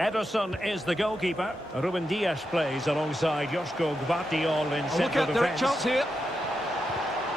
Ederson is the goalkeeper. Ruben Dias plays alongside Joško Gvardiol in central Look out, Derek, defence. chance here.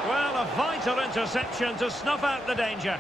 Well, a vital interception to snuff out the danger.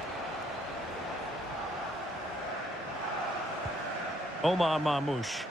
Omar Marmoush.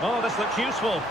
Oh, this looks useful.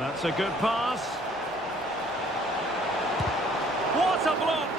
That's a good pass. What a block!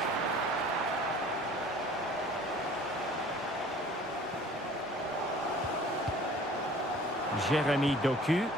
Jérémy Doku.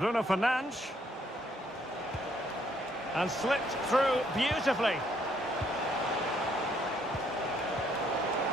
Bruno Fernandes. And slipped through beautifully.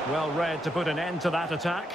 Well read to put an end to that attack.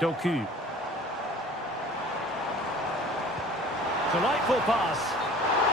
Doku. Delightful pass.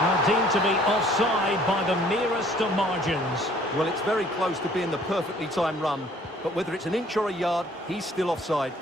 Now deemed to be offside by the merest of margins. Well, it's very close to being the perfectly timed run, but whether it's an inch or a yard, he's still offside.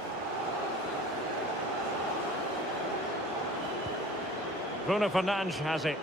Bruno Fernandes has it.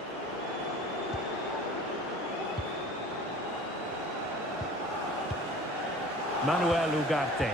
Manuel Ugarte.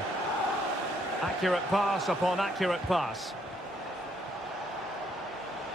Accurate pass upon accurate pass.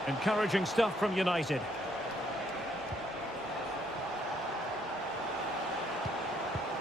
Encouraging stuff from United.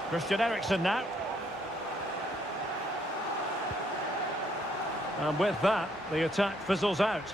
Christian Eriksen now. And with that, the attack fizzles out.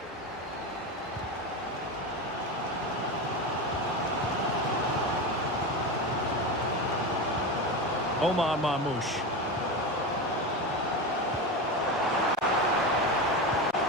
Omar Marmoush.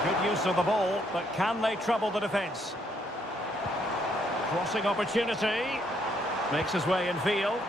Good use of the ball, but can they trouble the defence? Crossing opportunity. Makes his way in field.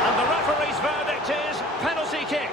And the referee's verdict is penalty kick.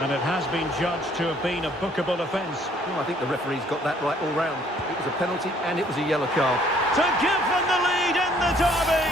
And it has been judged to have been a bookable offence. Well, I think the referee's got that right all round. It was a penalty and it was a yellow card. To give them the lead in the derby.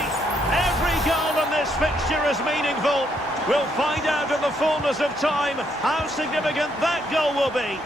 Every goal in this fixture is meaningful. We'll find out in the fullness of time how significant that goal will be.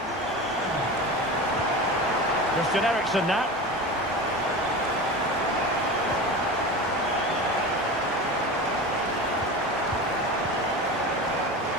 Christian Eriksen now.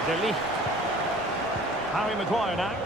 De Ligt. Harry Maguire now.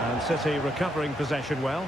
And City recovering possession well.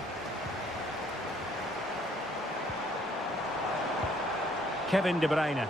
Kevin De Bruyne.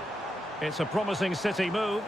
It's a promising City move.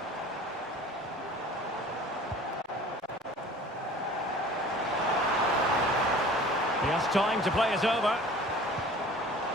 He has time to play it over.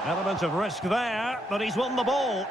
Element of risk there, but he's won the ball.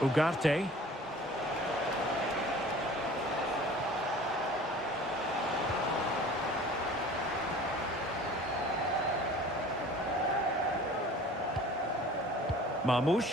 Ugarte. Marmoush.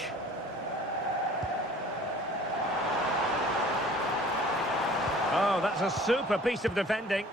Oh, that's a super piece of defending.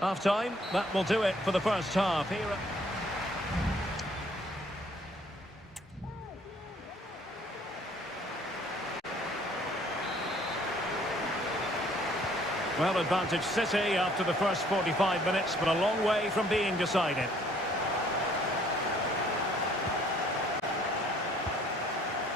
Half time, that will do it for the first half. Here. Well, advantage City after the first 45 minutes, but a long way from being decided.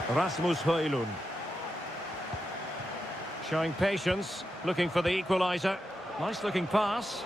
Rasmus Højlund. Showing patience, looking for the equaliser. Nice looking pass.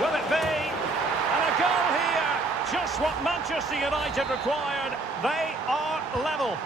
Will it be? And a goal here. Just what Manchester United required. They are level.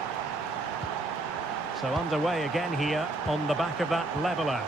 So underway again here on the back of that leveller.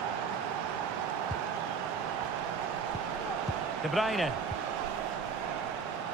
De Bruyne.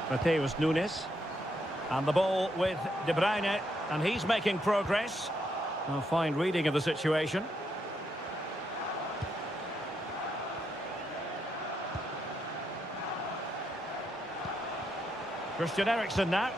Mateus Nunes. And the ball with De Bruyne. And he's making progress. A fine reading of the situation. Christian Eriksen now.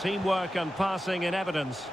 Teamwork and passing in evidence.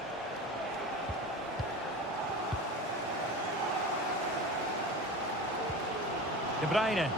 De Bruyne.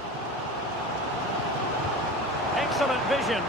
Excellent vision.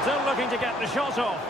Still looking to get the shot off.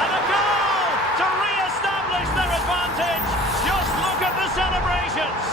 And a goal to re-establish their advantage. Just look at the celebrations.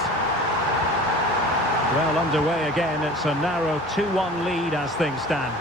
Well underway again. It's a narrow 2-1 lead as things stand.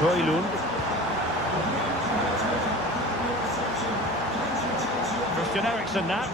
Højlund. Christian Eriksen now.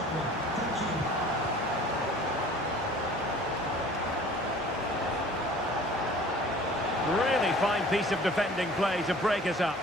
Really fine piece of defending play to break us up.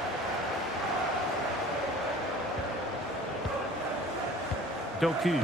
Doku.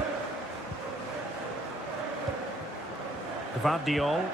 Gvardiol.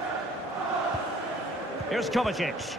Here's Kovacic.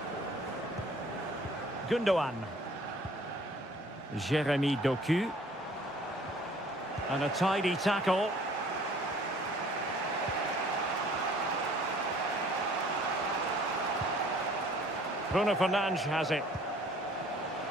Gundogan. Jeremy Doku. And a tidy tackle. Bruno Fernandes has it.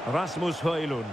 Rasmus Højlund.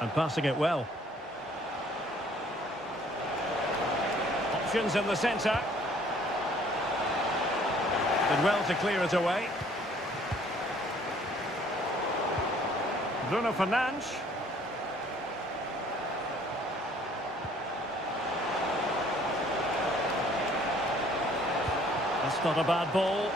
And passing it well. Options in the centre. Did well to clear it away. Bruno Fernandes. That's not a bad ball.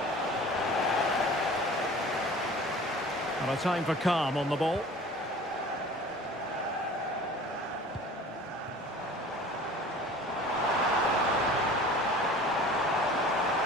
And a time for calm on the ball.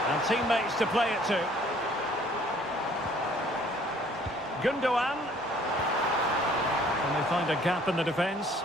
And teammates to play it to. Gundogan. And they find a gap in the defence.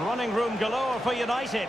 Running room galore for United.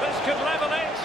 This could level it.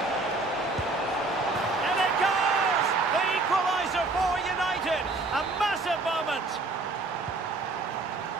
And it goes! The equaliser for United. A massive moment.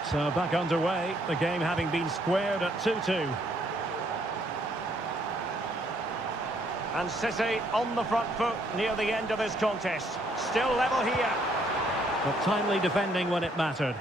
So back underway, the game having been squared at 2-2. And City on the front foot near the end of this contest. Still level here. But timely defending when it mattered.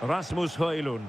Rasmus Højlund.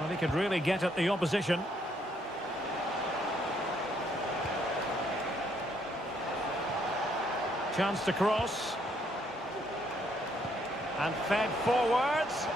Well, he could really get at the opposition. Chance to cross. And fed forwards.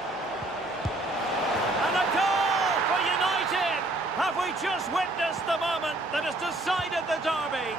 And a goal for United! Have we just witnessed the moment that has decided the derby?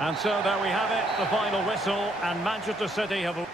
And so there we have it, the final whistle, and Manchester City have...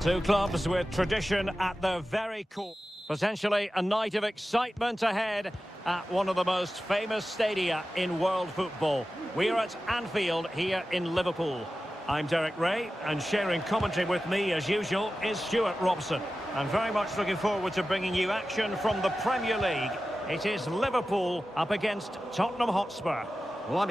Two clubs with tradition at their very core. Potentially a night of excitement ahead at one of the most famous stadia in world football. We're at Anfield here in Liverpool. I'm Derek Ray, and sharing commentary with me as usual is Stuart Robson. I'm very much looking forward to bringing you action from the Premier League. It is Liverpool up against Tottenham Hotspur. Well, I'm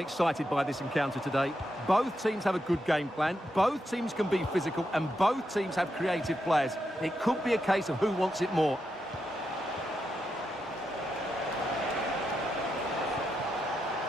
excited by this encounter today. Both teams have a good game plan, both teams can be physical, and both teams have creative players. It could be a case of who wants it more.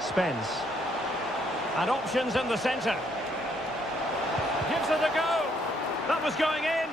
Spence. And options in the centre. Gives it a go. That was going in.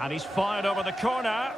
And he's fired over the corner.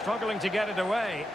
Struggling to get it away.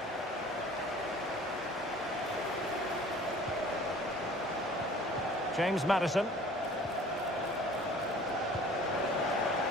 James Maddison.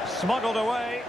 Smuggled away.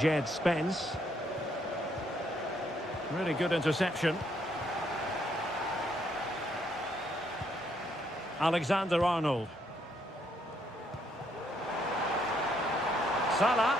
Jed Spence. Really good interception. Alexander-Arnold. Salah.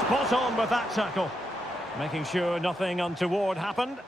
Spot on with that tackle. Making sure nothing untoward happened.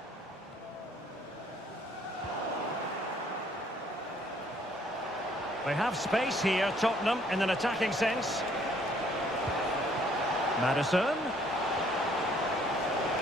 They have space here, Tottenham, in an attacking sense. Maddison.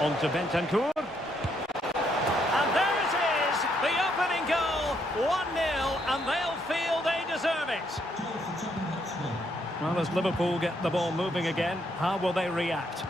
On to Bentancur. And there it is! The opening goal! 1-0, and they'll feel they deserve it. Well, as Liverpool get the ball moving again, how will they react?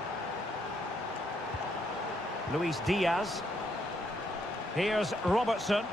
Luis Diaz. Here's Robertson.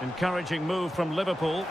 Encouraging move from Liverpool.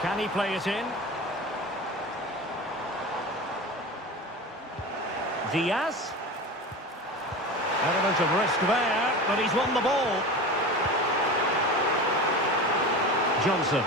Can he play it in? Diaz. Element of risk there, but he's won the ball. Johnson.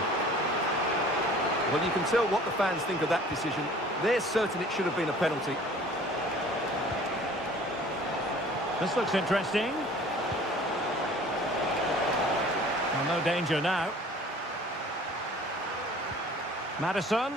Well, you can tell what the fans think of that decision. They're certain it should have been a penalty. This looks interesting. Well, no danger now. Maddison.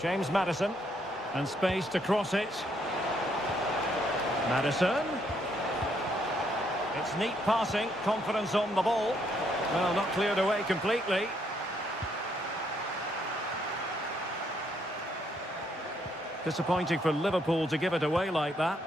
James Maddison. And space to cross it. Maddison. It's neat passing, confidence on the ball. Well, not cleared away completely. Disappointing for Liverpool to give it away like that.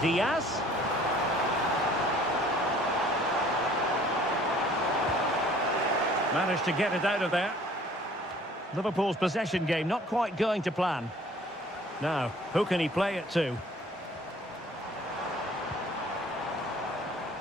Diaz. Managed to get it out of there. Liverpool's possession game not quite going to plan. Now, who can he play it to?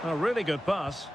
A really good pass.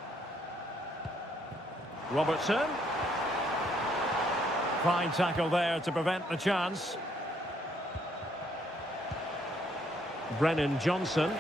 Robertson. Fine tackle there to prevent the chance. Brennan Johnson.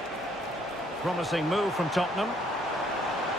Promising move from Tottenham.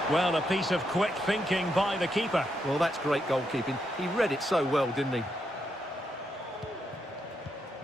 Well, a piece of quick thinking by the keeper. Well, that's great goalkeeping. He read it so well, didn't he?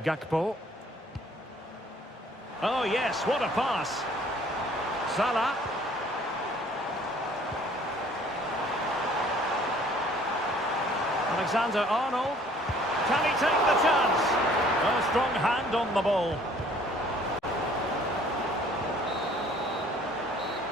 Gakpo. Oh, yes, what a pass. Salah. Alexander-Arnold. Can he take the chance? A strong hand on the ball.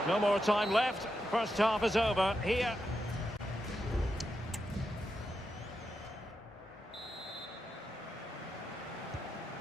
No more time left. First half is over here.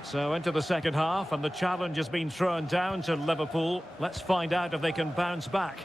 So into the second half, and the challenge has been thrown down to Liverpool. Let's find out if they can bounce back.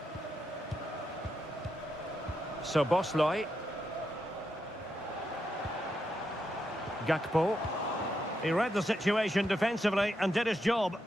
So Bosley. Gakpo. He read the situation defensively and did his job.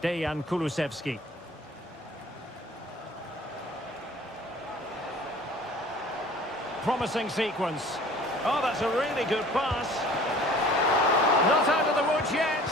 Dejan Kulusevski. promising sequence. Oh, that's a really good pass. Not out of the woods yet.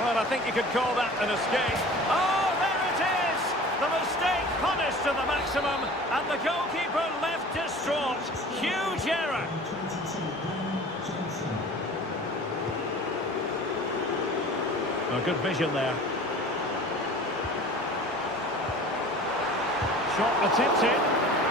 Well, I think you could call that an escape. Oh, there it is! The mistake punished to the maximum, and the goalkeeper left distraught. Huge error. Oh, good vision there. Shot attempted.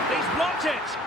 He's blocked it.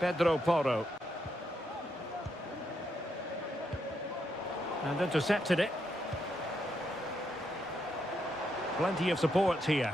Pedro Porro. And intercepted it. Plenty of support here.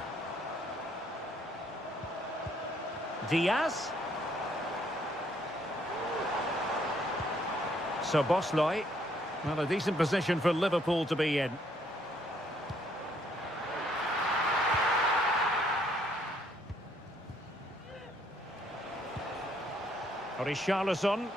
Diaz. Szoboszlai. Well, a decent position for Liverpool to be in. Richarlison.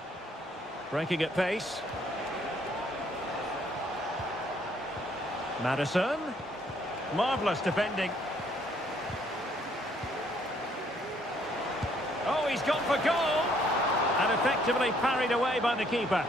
Breaking at pace. Maddison. Marvellous defending. Oh, he's gone for goal. And effectively parried away by the keeper.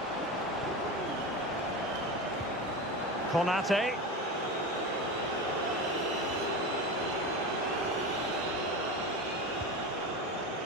Konate.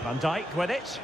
Van Dijk with it.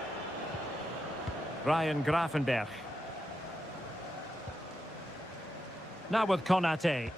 Ryan Gravenberch. Now with Konate.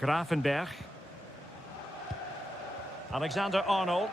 Gravenberch. Alexander-Arnold.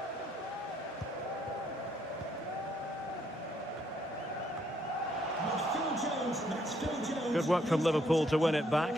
Good work from Liverpool to win it back.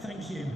Thank you.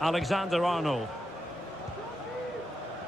Alexander-Arnold.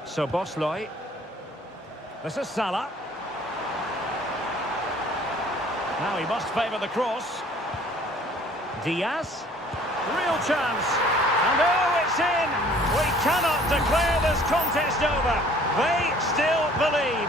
Szoboszlai. This is Salah. Now he must favour the cross. Diaz. Real chance. And oh, it's in! We cannot declare this contest over. They still believe.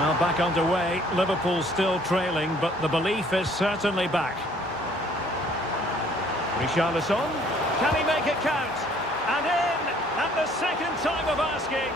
Now back underway. Liverpool still trailing, but the belief is certainly back. Richarlison. Can he make it count? And in! At the second time of asking.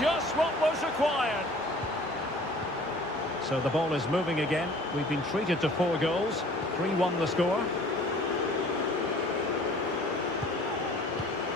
Just what was required. So the ball is moving again. We've been treated to 4 goals. 3-1 the score.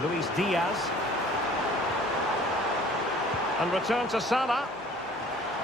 Luis Diaz. And return to Salah.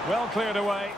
Well cleared away.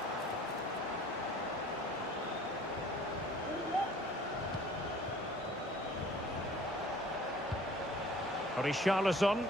Richarlison.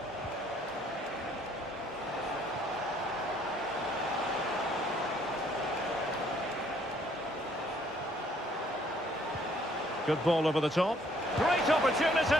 Good ball over the top. Great opportunity.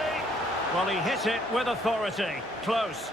Well, he hit it with authority. Close.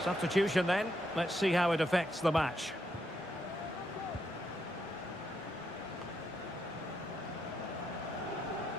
Substitution then. Let's see how it affects the match.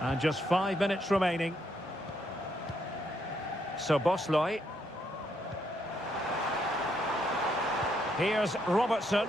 And just 5 minutes remaining. Szoboszlai. Here's Robertson.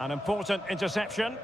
An important interception.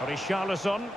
Richarlison.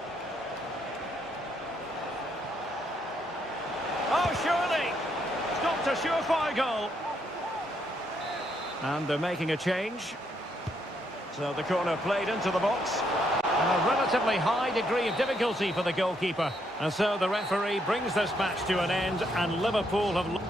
Oh, surely! Stopped a surefire goal. And they're making a change. So the corner played into the box. And a relatively high degree of difficulty for the goalkeeper. And so the referee brings this match to an end, and Liverpool have...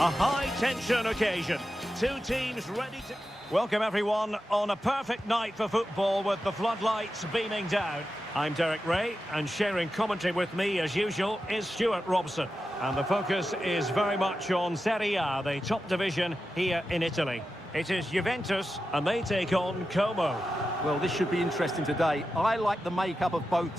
A high-tension occasion. Two teams ready to... Welcome, everyone, on a perfect night for football with the floodlights beaming down. I'm Derek Ray, and sharing commentary with me, as usual, is Stuart Robson. And the focus is very much on Seria, the top division here in Italy. It is Juventus, and they take on Como. Well, this should be interesting today. I like the makeup of both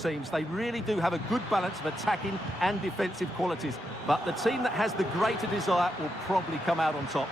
teams. They really do have a good balance of attacking and defensive qualities. But the team that has the greater desire will probably come out on top.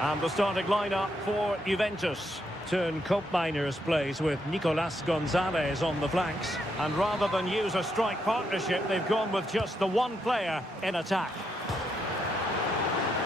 And the starting lineup for Juventus. Turn Koopmeiners plays with Nicolas Gonzalez on the flanks. And rather than use a strike partnership, they've gone with just the one player in attack.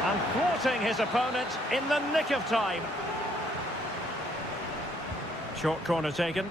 And thwarting his opponent in the nick of time. Short corner taken.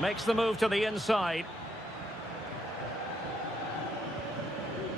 Makes the move to the inside.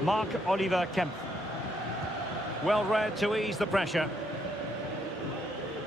Marc-Oliver Kempf. Well read to ease the pressure.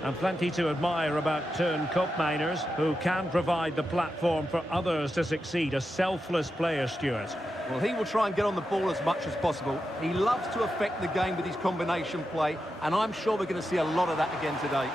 And plenty to admire about Turn Koopmeiners, who can provide the platform for others to succeed. A selfless player, Stuart. Well, he will try and get on the ball as much as possible. He loves to affect the game with his combination play, and I'm sure we're going to see a lot of that again today.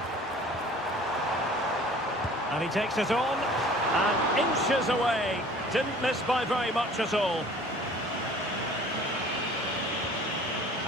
And he takes it on, and inches away. Didn't miss by very much at all.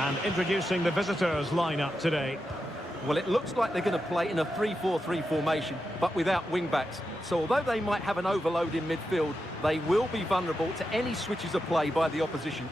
And introducing the visitors' lineup today. Well, it looks like they're going to play in a 3-4-3 formation, but without wing-backs. So although they might have an overload in midfield, they will be vulnerable to any switches of play by the opposition.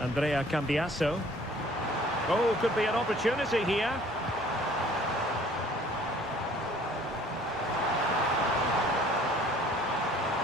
Andrea Cambiasso. Oh, could be an opportunity here.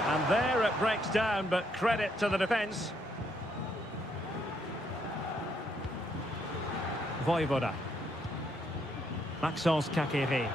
And there it breaks down, but credit to the defence. Voivoda. Maxence Kakere.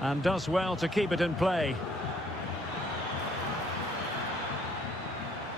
And does well to keep it in play.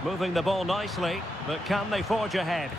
Moving the ball nicely, but can they forge ahead?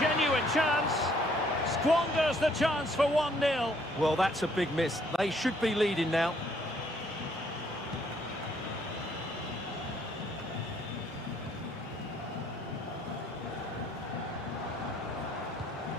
Genuine chance. Squanders the chance for 1-0. Well, that's a big miss. They should be leading now.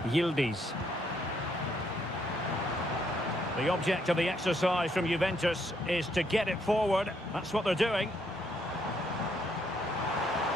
Yildiz. The object of the exercise from Juventus is to get it forward. That's what they're doing.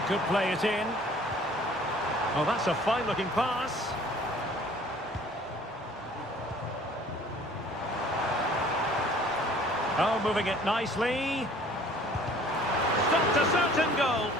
Could play it in. Oh, that's a fine-looking pass. Oh, moving it nicely. Stopped a certain goal.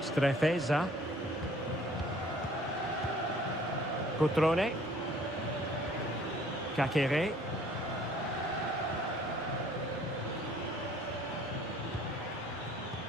Strefeza. Cotrone. Kakere.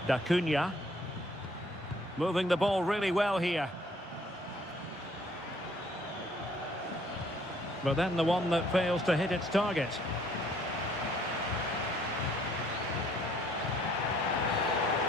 D'Acunha. Moving the ball really well here. But then the one that fails to hit its target.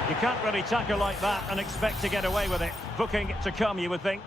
You can't really tackle like that and expect to get away with it. Booking to come, you would think.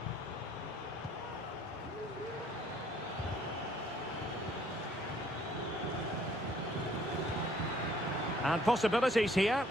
And possibilities here.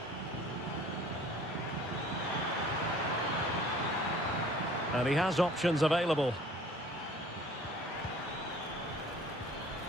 And he has options available.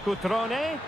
Cutrone.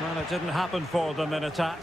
Well, it didn't happen for them in attack.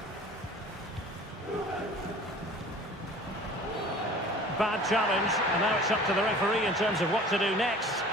Bad challenge, and now it's up to the referee in terms of what to do next.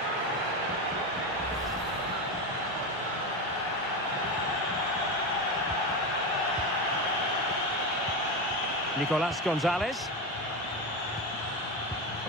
Nicolas Gonzalez.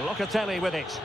Locatelli with it.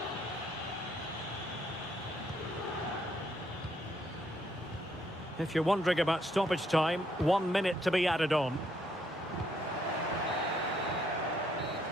If you're wondering about stoppage time, 1 minute to be added on.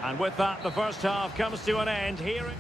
And with that, the first half comes to an end here.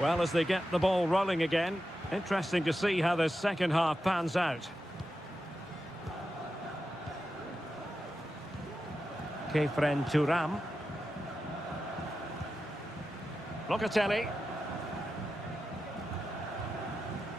Well, as they get the ball rolling again, Interesting to see how the second half pans out. Kefren Turam. Locatelli.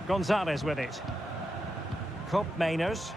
Gonzalez with it. Cup Mainers.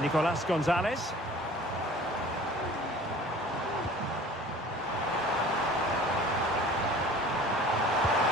Nicolas Gonzalez.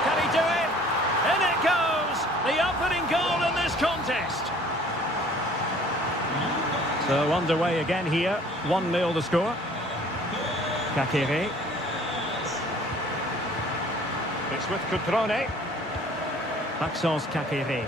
Can he do it? In it goes! The opening goal in this contest. So underway again here. 1-0 the score. Kakere. It's with Cutrone. Maxence Kakere.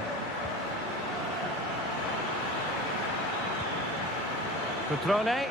Cutrone.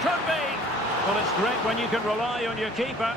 Could be. Well, it's great when you can rely on your keeper.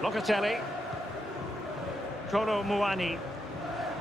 Locatelli. Koro Muani.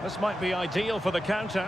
This might be ideal for the counter.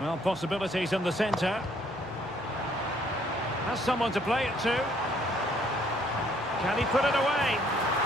Well, possibilities in the centre. Has someone to play it to. Can he put it away?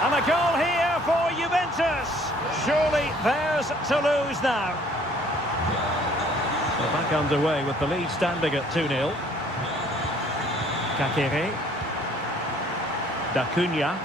And a goal here for Juventus. Surely theirs to lose now. We're back underway with the lead standing at 2-0. Kakere. D'Acunha.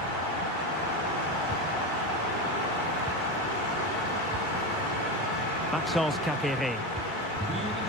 Maxence Kakere.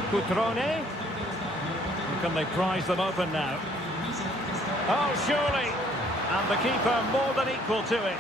Cutrone. Can they prize them open now? Oh, surely. And the keeper more than equal to it.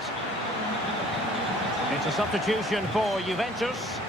It's a substitution for Juventus.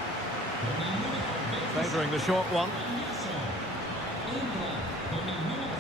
Favouring the short one.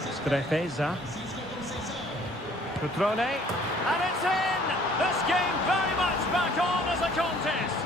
Strefeza. Cutrone. And it's in! This game very much back on as a contest.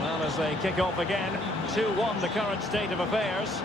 Well, as they kick off again, 2-1 the current state of affairs.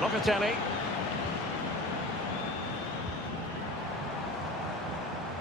Locatelli.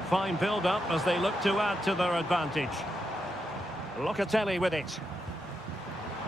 Fine build-up as they look to add to their advantage. Locatelli with it.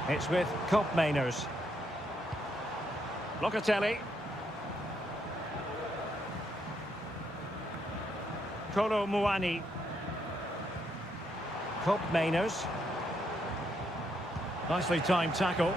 It's with Cup Mainers. Locatelli. Koro Muani. Cup Mainers. Nicely timed tackle.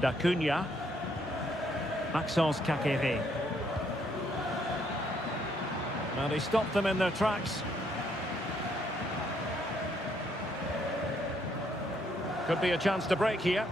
D'Acunha. Maxence Kakere. And he stopped them in their tracks. Could be a chance to break here.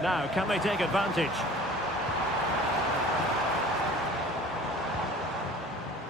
Now, can they take advantage?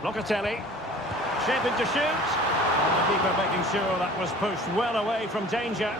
Locatelli. Shaping to shoot. And the keeper making sure that was pushed well away from danger.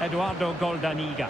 Eduardo Goldaniga.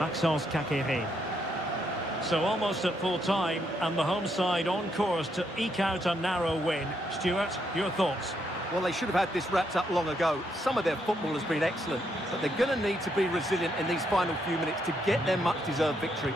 Maxence Kakere. So almost at full time, and the home side on course to eke out a narrow win. Stuart, your thoughts? Well, they should have had this wrapped up long ago. Some of their football has been excellent, but they're going to need to be resilient in these final few minutes to get their much-deserved victory.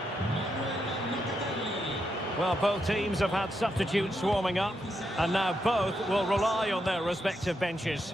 Well, both teams have had substitutes warming up, and now both will rely on their respective benches.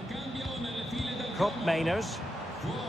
Cup Mainers.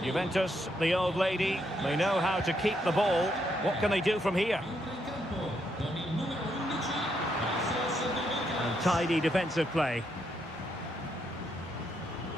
Juventus, the old lady, they know how to keep the ball. What can they do from here? And tidy defensive play.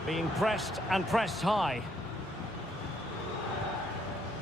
Being pressed and pressed high.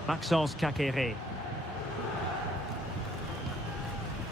Maxence Kakere.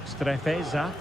Strefeza.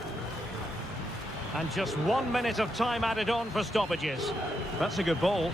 And just 1 minute of time added on for stoppages. That's a good ball.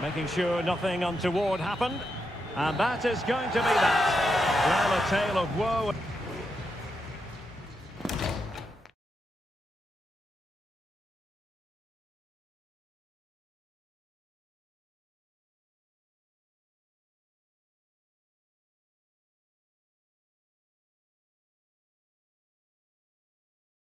Making sure nothing untoward happened. And that is going to be that. Well, a tale of woe.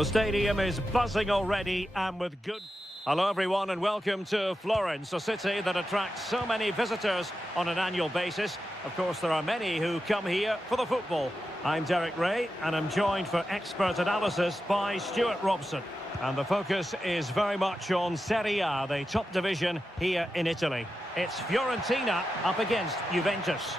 The stadium is buzzing already and with good... Hello everyone and welcome to Florence, a city that attracts so many visitors on an annual basis. Of course, there are many who come here for the football. I'm Derek Ray and I'm joined for expert analysis by Stuart Robson. And the focus is very much on Seria, the top division here in Italy. It's Fiorentina up against Juventus.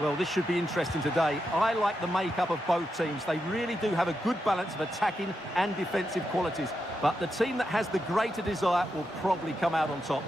Well, this should be interesting today. I like the makeup of both teams. They really do have a good balance of attacking and defensive qualities. But the team that has the greater desire will probably come out on top.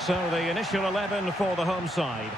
So the initial 11 for the home side.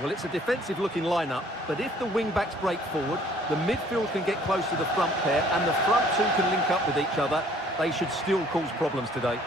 Well, it's a defensive-looking lineup, but if the wing-backs break forward, the midfield can get close to the front pair, and the front two can link up with each other, they should still cause problems today.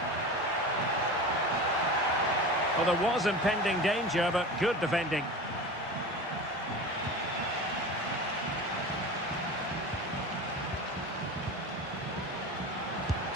Well, there was impending danger, but good defending.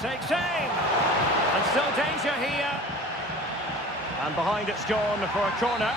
Takes aim! And still danger here. And behind it's gone for a corner.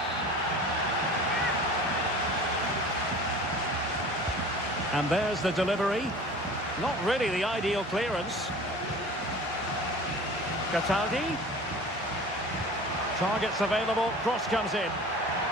And there's the delivery. Not really the ideal clearance. Cataldi. Targets available, cross comes in.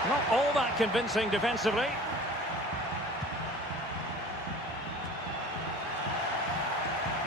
Not all that convincing defensively.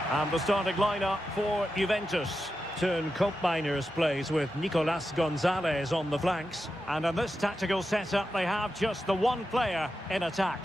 And the starting lineup for Juventus. Turn Miners plays with Nicolas Gonzalez on the flanks. And in this tactical setup, they have just the one player in attack.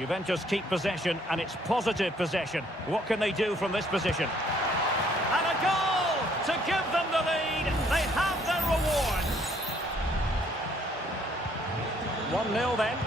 Juventus keep possession, and it's positive possession. What can they do from this position? And a goal to give them the lead. They have their reward. 1-0 then.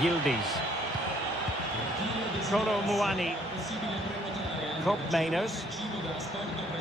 Yildiz. Kolo Muani. Mainers.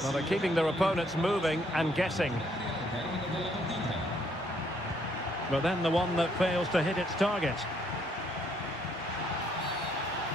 Well, they're keeping their opponents moving and guessing. But then the one that fails to hit its target.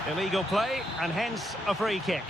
Illegal play, and hence a free kick.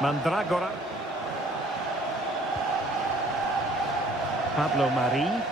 Mandragora. Pablo Mari.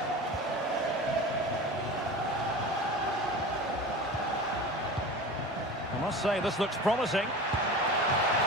I must say this looks promising.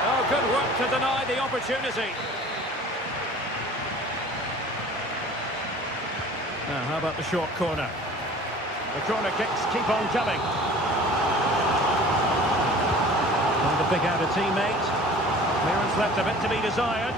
Oh, good work to deny the opportunity. Now, how about the short corner? The corner kicks keep on coming. Trying to pick out a teammate. Clearance left a bit to be desired.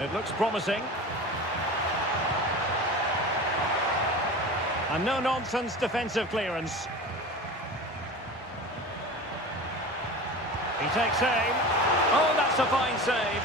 It looks promising. And no-nonsense defensive clearance. He takes aim. Oh, that's a fine save.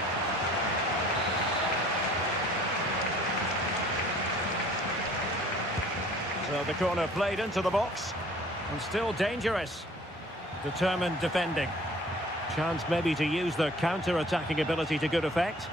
So the corner played into the box. And still dangerous. Determined defending. Chance maybe to use their counter-attacking ability to good effect.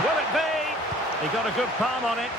Will it be? He got a good palm on it.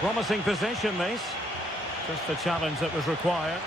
Promising position, this. Just the challenge that was required.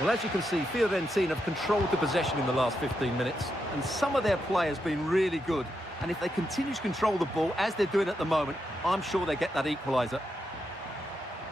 Well, as you can see, Fiorentina have controlled the possession in the last 15 minutes, and some of their players have been really good. And if they continue to control the ball, as they're doing at the moment, I'm sure they get that equaliser.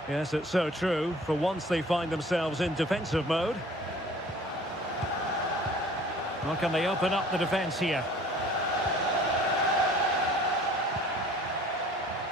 Yes, it's so true. For once they find themselves in defensive mode. Well, can they open up the defence here?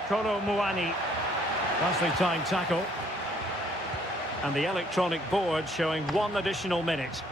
Kolo Muani. Nicely timed tackle. And the electronic board showing 1 additional minute.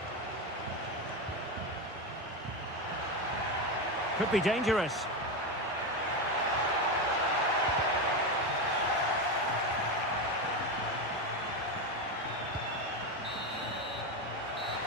Could be dangerous.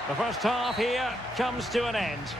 The first half here comes to an end.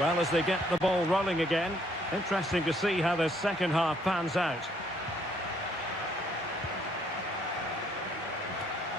Well, as they get the ball rolling again, interesting to see how the second half pans out.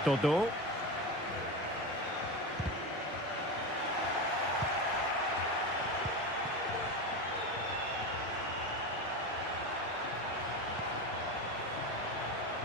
Todo.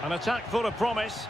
An attack full of promise.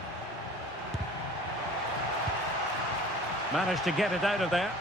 Managed to get it out of there.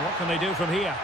What can they do from here?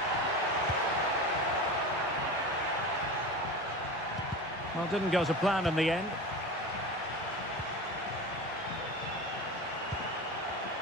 Well, didn't go to plan in the end.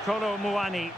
Kolo Muani.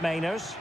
Mainers.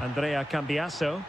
Andrea Cambiasso.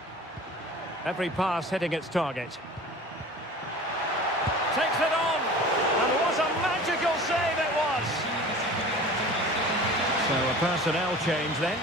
Every pass hitting its target. Takes it on. And what a magical save it was. So a personnel change then.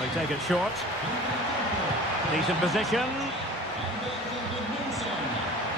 They take it short. Decent position.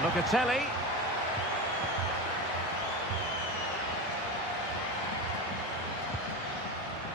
Locatelli.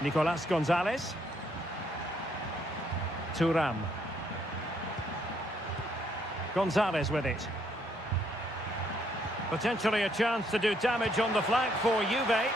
Nicolas Gonzalez. Thuram. Gonzalez with it. Potentially a chance to do damage on the flank for Juve.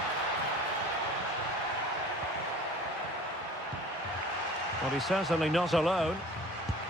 Well, he's certainly not alone.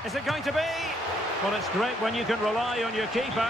Is it going to be? Well, it's great when you can rely on your keeper.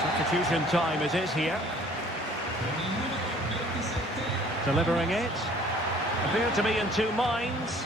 Substitution time it is here. Delivering it. Appeared to be in two minds.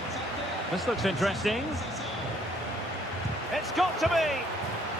This looks interesting. It's got to be!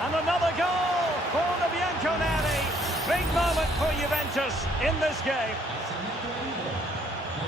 And another goal for the Bianconeri. Big moment for Juventus in this game.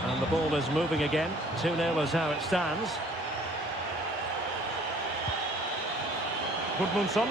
And the ball is moving again. 2-0 is how it stands. Gudmundsson.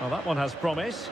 Well, that one has promise.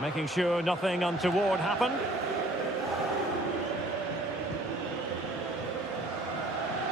Making sure nothing untoward happened.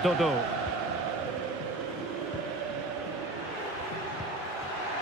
Dodo.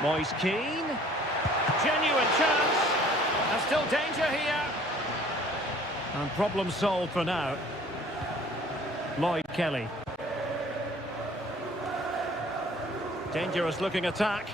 Moise Keane. Genuine chance. And still danger here. And problem solved for now. Lloyd Kelly. Dangerous looking attack.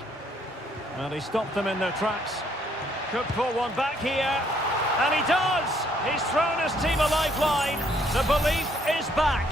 And he stopped them in their tracks. Could pull one back here. And he does! He's thrown his team a lifeline. The belief is back.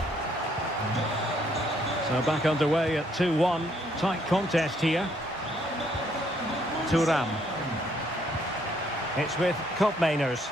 So back underway at 2-1. Tight contest here. Thuram. It's with Mainers.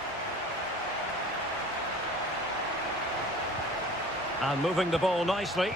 And moving the ball nicely.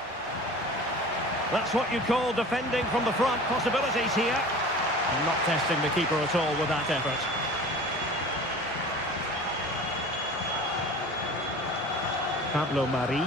That's what you call defending from the front. Possibilities here. And not testing the keeper at all with that effort. Pablo Mari.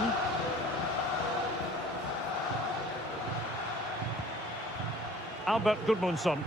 Albert Gudmundsson.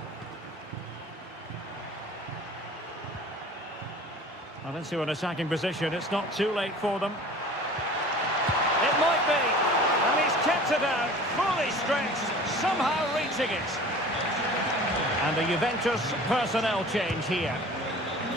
Well, into an attacking position. It's not too late for them. It might be. And he's kept it out. Fully stretched. Somehow reaching it. And a Juventus personnel change here.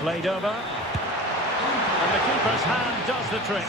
Played over. And the keeper's hand does the trick.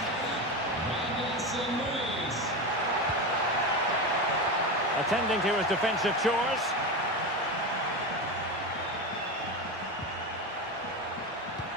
Attending to his defensive chores.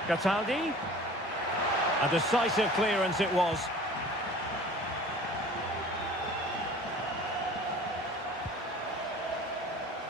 Cataldi. A decisive clearance it was.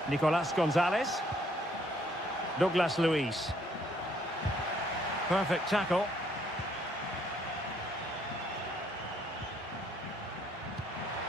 Nicolas Gonzalez. Douglas Luiz. Perfect tackle.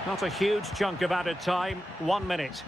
Not a huge chunk of added time. 1 minute.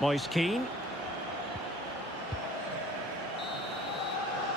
Moise Keane.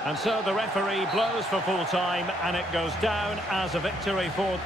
And so the referee blows for full time, and it goes down as a victory for...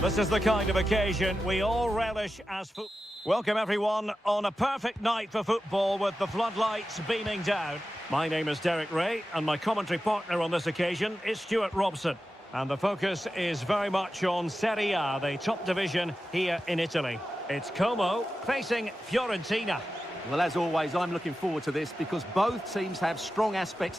This is the kind of occasion we all relish as football. Welcome everyone on a perfect night for football with the floodlights beaming down. My name is Derek Ray and my commentary partner on this occasion is Stuart Robson. And the focus is very much on Seria, the top division here in Italy. It's Como facing Fiorentina. Well, as always, I'm looking forward to this because both teams have strong aspects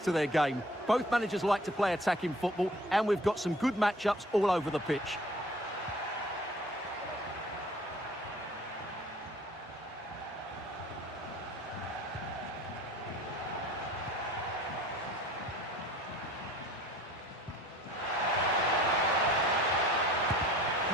to their game. Both managers like to play attacking football, and we've got some good matchups all over the pitch.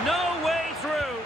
No way through.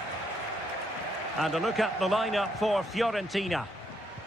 And a look at the lineup for Fiorentina.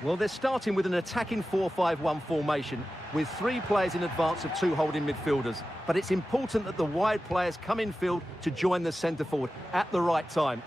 Well, they're starting with an attacking 4-5-1 formation with 3 players in advance of 2 holding midfielders. But it's important that the wide players come in field to join the centre forward at the right time.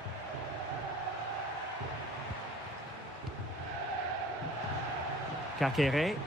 Kakere.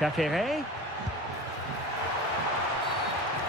Kakere.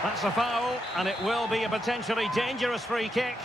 That's a foul, and it will be a potentially dangerous free kick.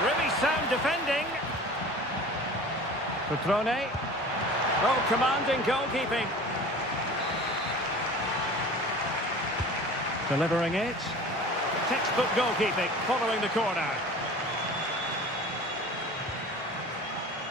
Really sound defending. Cutrone. Oh, commanding goalkeeping. Delivering it. Textbook goalkeeping following the corner.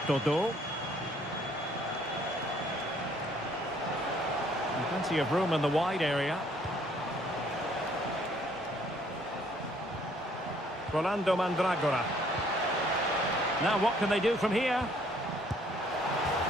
Dodo. Plenty of room in the wide area. Rolando Mandragora. Now what can they do from here?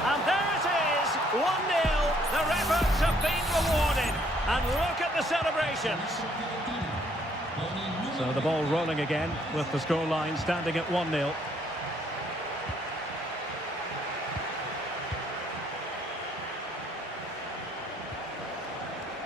And there it is! 1-0. Their efforts have been rewarded. And look at the celebrations. So the ball rolling again with the scoreline standing at 1-0.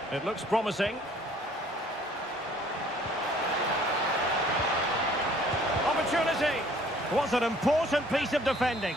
It looks promising. Opportunity. Was an important piece of defending.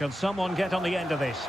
Can someone get on the end of this?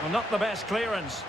Well, not the best clearance.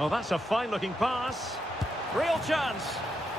Oh, that's a fine-looking pass. Real chance.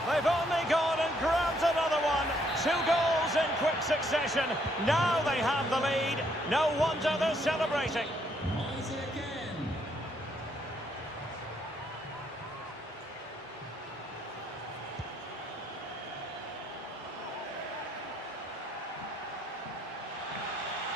They've only gone and grabbed another one. 2 goals in quick succession. Now they have the lead. No wonder they're celebrating.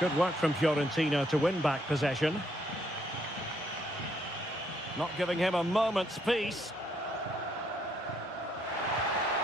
Good work from Fiorentina to win back possession. Not giving him a moment's peace.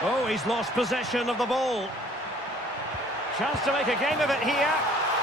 Oh, he's lost possession of the ball. Chance to make a game of it here.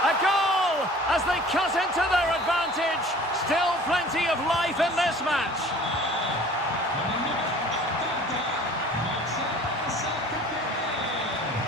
A goal as they cut into their advantage. Still plenty of life in this match.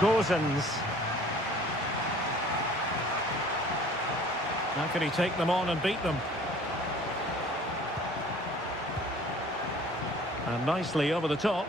Gozens. How can he take them on and beat them? And nicely over the top.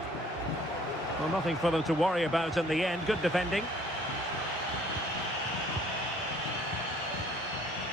Well, nothing for them to worry about in the end. Good defending.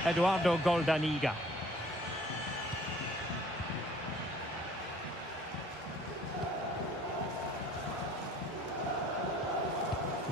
Eduardo Goldaniga.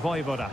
Voivoda.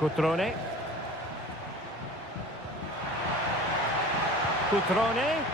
Cutrone. Cutrone.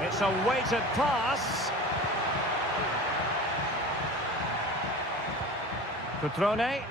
It's a weighted pass. Cutrone.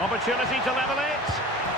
Opportunity to level it.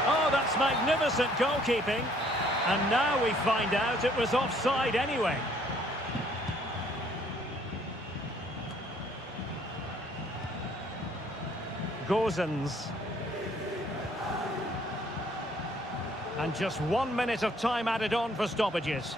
Oh, that's magnificent goalkeeping. And now we find out it was offside anyway. Gozens. And just 1 minute of time added on for stoppages.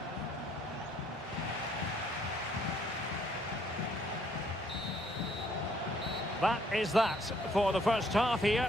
That is that for the first half here.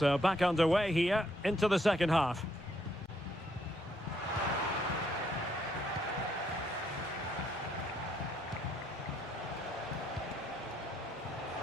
So back underway here into the second half.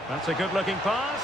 That's a good-looking pass.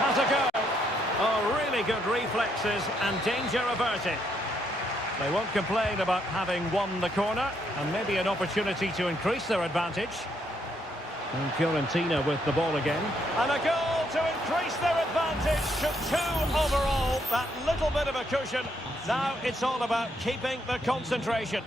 Has a go. Oh, really good reflexes and danger averted. They won't complain about having won the corner and maybe an opportunity to increase their advantage. And Fiorentina with the ball again. And a goal to increase their advantage to 2 overall. That little bit of a cushion. Now it's all about keeping the concentration.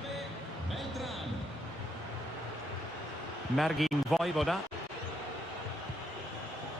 Mergin Vojvoda.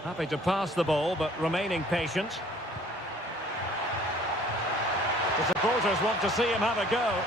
Happy to pass the ball, but remaining patient. The supporters want to see him have a go.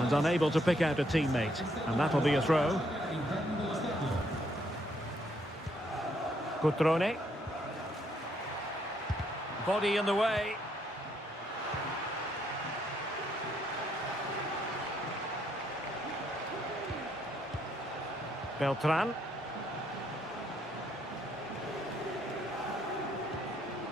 And unable to pick out a teammate. And that'll be a throw. Cutrone. Body in the way. Beltran.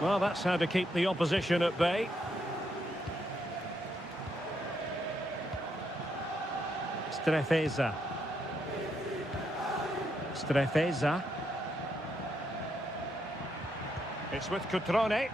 Well, that's how to keep the opposition at bay. Strefeza. Strefeza. It's with Cutrone.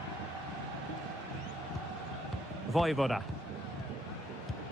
Vojvoda.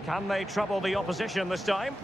Can they trouble the opposition this time?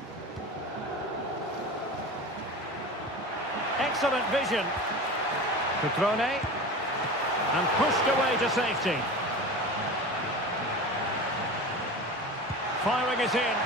Excellent vision. Cutrone. And pushed away to safety. Firing it in.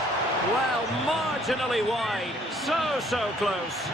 Well, marginally wide. So close.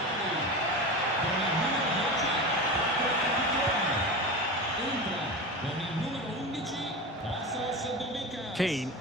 Keane.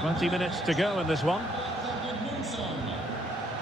20 minutes to go in this one.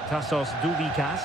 Tassos Douvikas.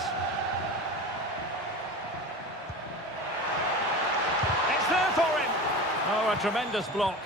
It's there for him. Oh, a tremendous block.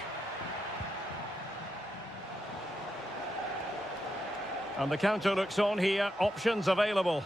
And the counter looks on here. Options available.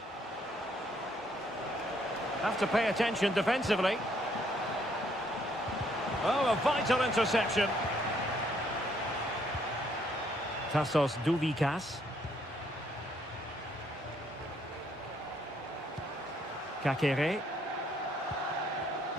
Have to pay attention defensively. Oh, a vital interception. Tassos Douvikas. Kakere.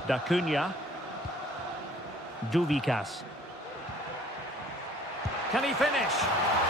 D'Acunha. Douvikas. Can he finish?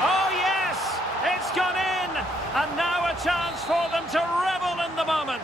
Oh, yes! It's gone in! And now a chance for them to revel in the moment.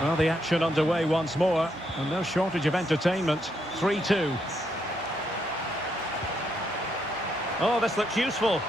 Well, the action underway once more. And no shortage of entertainment. 3-2. Oh, this looks useful.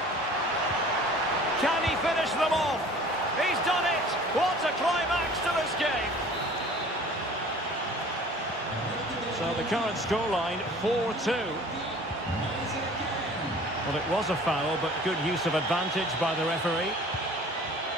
Can he finish them off? He's done it! What a climax to this game! So the current scoreline, 4-2. Well, it was a foul, but good use of advantage by the referee.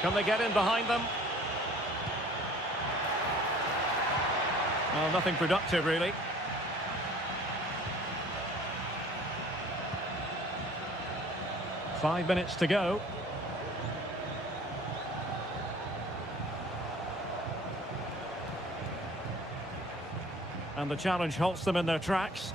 Can they get in behind them? Well, nothing productive, really. Five minutes to go. And the challenge halts them in their tracks.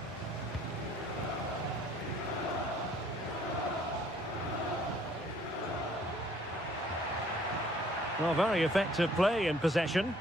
Well, very effective play in possession.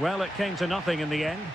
Well, it came to nothing in the end.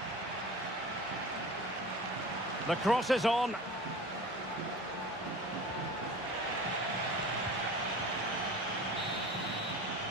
The cross is on.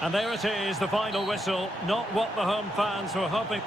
And there it is, the final whistle. Not what the home fans were hoping.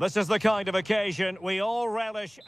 This is the kind of occasion we all relish.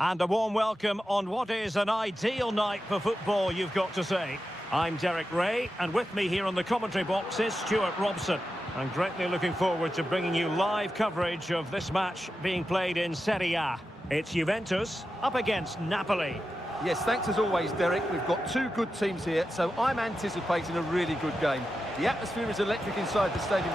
And a warm welcome on what is an ideal night for football, you've got to say. I'm Derek Ray, and with me here on the commentary box is Stuart Robson. I'm greatly looking forward to bringing you live coverage of this match being played in Seria. It's Juventus up against Napoli. Yes, thanks as always, Derek. We've got two good teams here, so I'm anticipating a really good game. The atmosphere is electric inside the stadium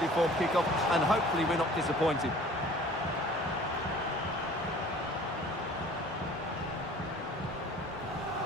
before kick-off, and hopefully we're not disappointed.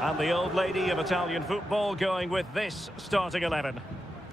And the old lady of Italian football going with this starting 11.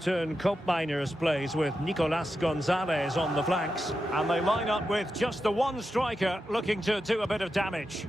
Turn Koopmeiners plays with Nicolas Gonzalez on the flanks. And they line up with just the one striker looking to do a bit of damage.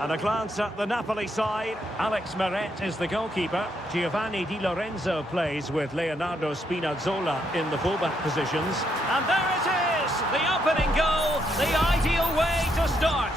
And a glance at the Napoli side. Alex Meret is the goalkeeper. Giovanni Di Lorenzo plays with Leonardo Spinazzola in the fullback positions. And there it is! The opening goal, the ideal way to start.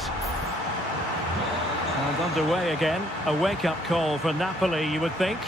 And underway again. A wake-up call for Napoli, you would think.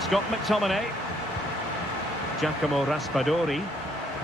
Scott McTominay. Giacomo Raspadori.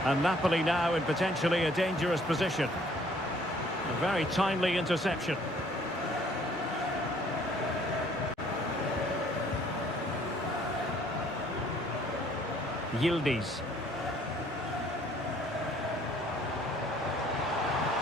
And Napoli now in potentially a dangerous position. A very timely interception. Yildiz.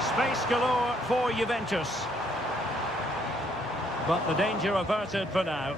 Space galore for Juventus. But the danger averted for now.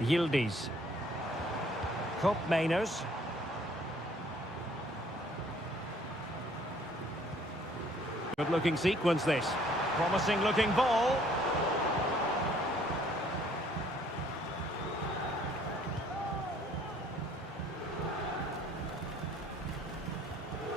Yildiz. Koopmeiners. Good looking sequence this. Promising looking ball.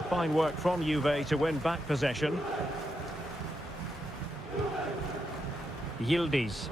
Fine work from Juve to win back possession. Yildiz.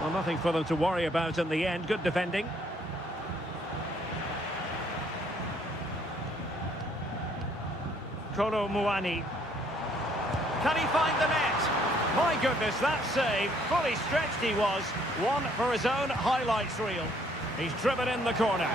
Well, nothing for them to worry about in the end. Good defending. Kolo Muani. Can he find the net? My goodness, that save. Fully stretched he was. One for his own highlights reel. He's driven in the corner.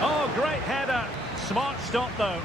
Oh, great header. Smart stop, though.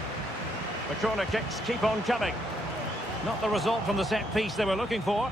The corner kicks keep on coming. Not the result from the set piece they were looking for.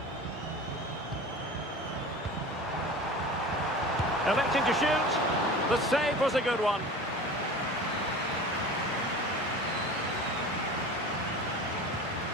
Electing to shoot. The save was a good one.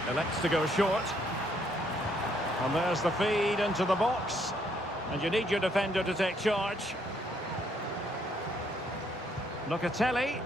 Elects to go short. And there's the feed into the box. And you need your defender to take charge. Locatelli.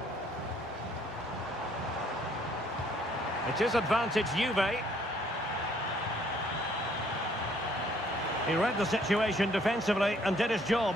It is advantage Juve. He read the situation defensively and did his job.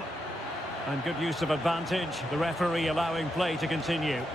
And good use of advantage, the referee allowing play to continue.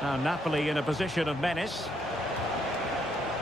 Now Napoli in a position of menace.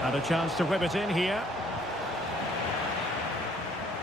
And a chance to whip it in here.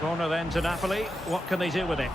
Corner then to Napoli. What can they do with it?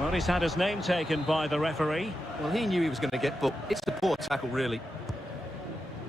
Well, he's had his name taken by the referee. Well, he knew he was going to get booked. It's a poor tackle, really.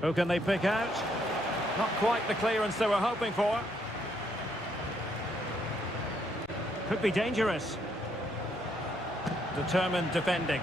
Who can they pick out? Not quite the clearance they were hoping for. Could be dangerous. Determined defending.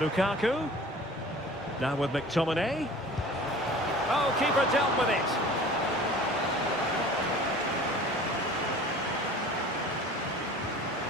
Lukaku. Now with McTominay. Oh, keeper dealt with it.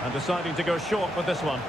And deciding to go short with this one.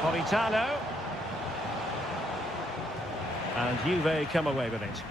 Politano. And Juve come away with it.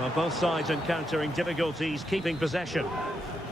Well, both sides encountering difficulties keeping possession.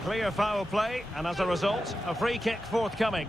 Clear foul play, and as a result, a free kick forthcoming.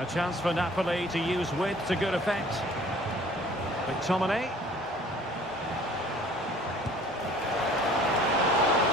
A chance for Napoli to use width to good effect. McTominay.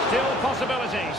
Still possibilities.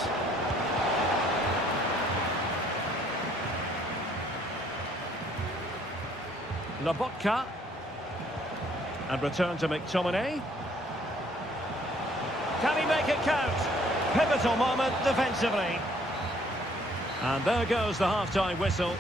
Lobotka. And return to McTominay. Can he make it count? Pivotal moment defensively. And there goes the half-time whistle.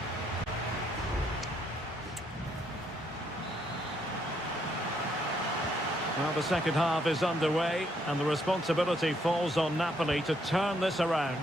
Well, the second half is underway, and the responsibility falls on Napoli to turn this around.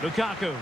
Lukaku.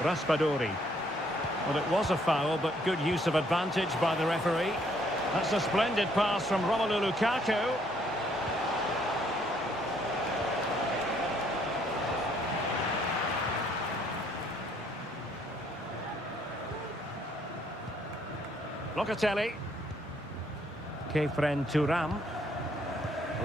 Raspadori. Well, it was a foul, but good use of advantage by the referee. That's a splendid pass from Romelu Lukaku. Locatelli. Kefren Thuram.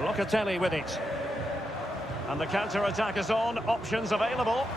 Locatelli with it. And the counter-attack is on. Options available.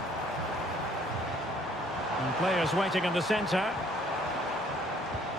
And players waiting in the centre.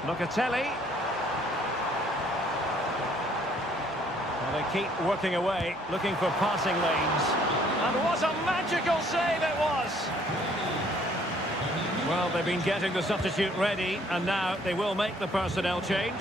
Locatelli. Well, they keep working away, looking for passing lanes. And what a magical save it was! Well, they've been getting the substitute ready, and now they will make the personnel change.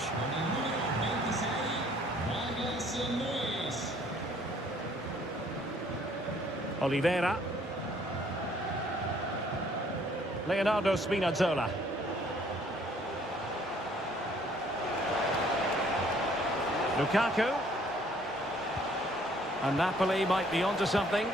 Oliveira. Leonardo Spinazzola. Lukaku. And Napoli might be onto something.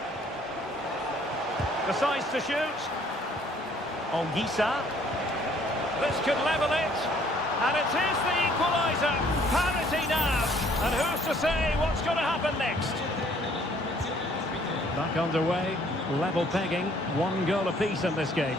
Decides to shoot. Ongisa. This could level it. And it is the equaliser. Parity now. And who's to say what's going to happen next? Back underway. Level pegging. 1 goal apiece in this game.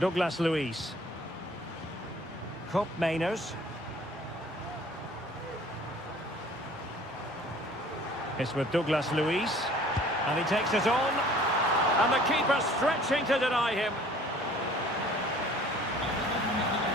Douglas Luiz. Cup Mainers. It's with Douglas Luiz. And he takes it on. And the keeper stretching to deny him.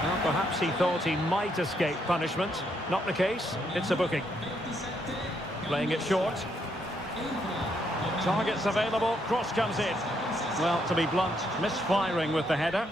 Well, perhaps he thought he might escape punishment. Not the case. It's a booking. Playing it short. Targets available. Cross comes in. Well, to be blunt, misfiring with the header.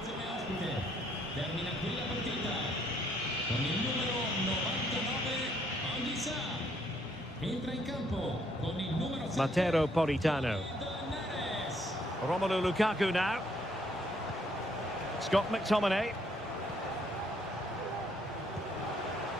Matteo Politano. Romelu Lukaku now. Scott McTominay.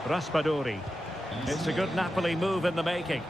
Raspadori. It's a good Napoli move in the making.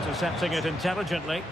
Intercepting it intelligently.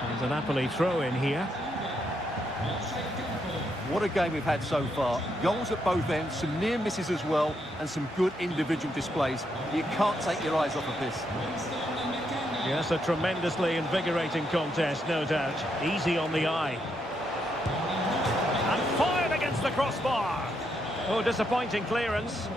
And a Napoli throw in here. What a game we've had so far. Goals at both ends, some near misses as well, and some good individual displays. You can't take your eyes off of this. Yes, a tremendously invigorating contest, no doubt. Easy on the eye. And fired against the crossbar. Oh, disappointing clearance.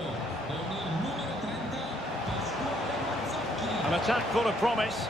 An attack full of promise.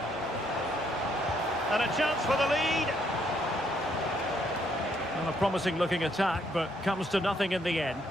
And a chance for the lead. Well, a promising looking attack, but comes to nothing in the end.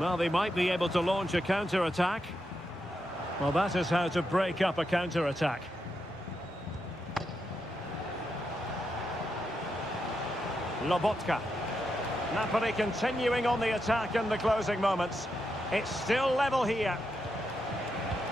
Well, they might be able to launch a counter-attack. Well, that is how to break up a counter-attack. Lobotka. Napoli continuing on the attack in the closing moments. It's still level here.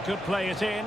Could play it in.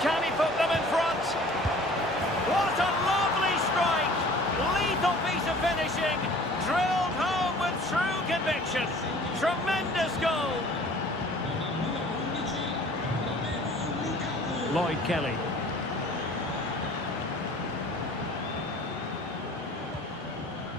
Can he put them in front? What a lovely strike! Lethal piece of finishing. Drilled home with true conviction. Tremendous goal. Lloyd Kelly.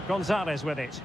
Gonzalez with it.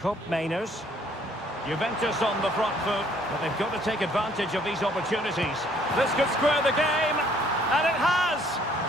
Cup Mainers. Juventus on the front foot, but they've got to take advantage of these opportunities. This could square the game, and it has!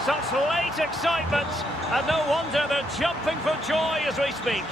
Such late excitement, and no wonder they're jumping for joy as we speak.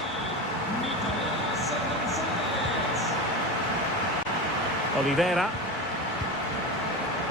Oliveira.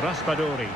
Raspadori.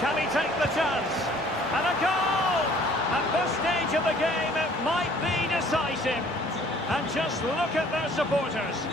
Can he take the chance? And a goal! At this stage of the game, it might be decisive. And just look at their supporters.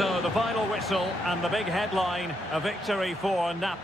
So the final whistle and the big headline, a victory for Nap.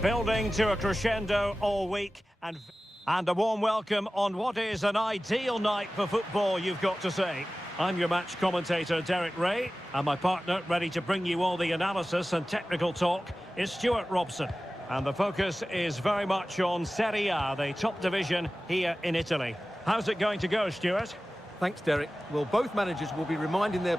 Building to a crescendo all week and a warm welcome on what is an ideal night for football, you've got to say. I'm your match commentator, Derek Ray, and my partner, ready to bring you all the analysis and technical talk, is Stuart Robson. And the focus is very much on Seria, the top division here in Italy. How's it going to go, Stuart? Thanks, Derek. Well, both managers will be reminding their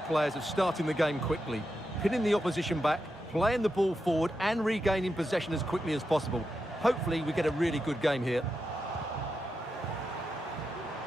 players of starting the game quickly, pinning the opposition back, playing the ball forward and regaining possession as quickly as possible. Hopefully we get a really good game here.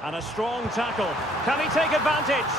And a strong tackle. Can he take advantage?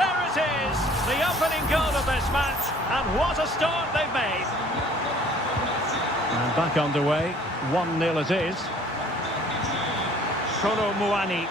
There it is, the opening goal of this match, and what a start they've made. And back underway, 1-0 it is. Kolo Muani.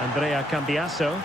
Andrea Cambiasso.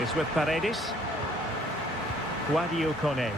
It's with Paredes. Guadio Kone.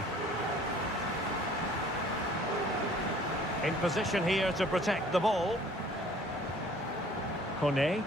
In position here to protect the ball. Kone.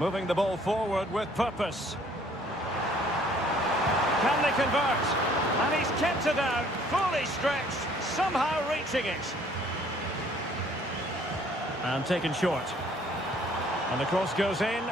Moving the ball forward with purpose. Can they convert? And he's kept it out, fully stretched, somehow reaching it. And taken short. And the cross goes in.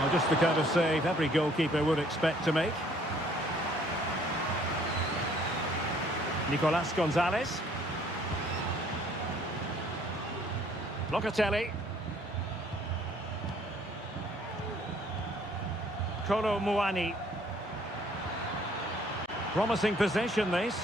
Well, just the kind of save every goalkeeper would expect to make. Nicolas Gonzalez. Locatelli. Kolo Muani. Promising possession, this.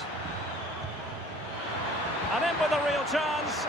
And in with a real chance.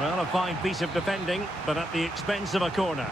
Well, a fine piece of defending, but at the expense of a corner.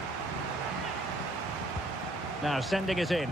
Now sending it in.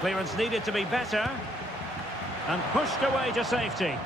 Clearance needed to be better. And pushed away to safety.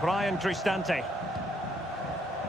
Brian Cristante.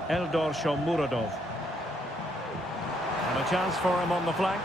Eldor Shomurodov. And a chance for him on the flank.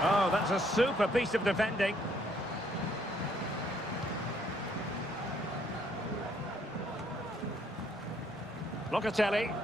Oh, that's a super piece of defending. Locatelli.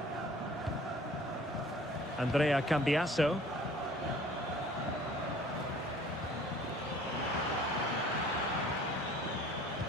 Andrea Cambiasso.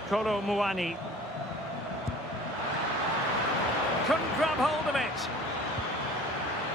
Kolo Muani. Couldn't grab hold of it.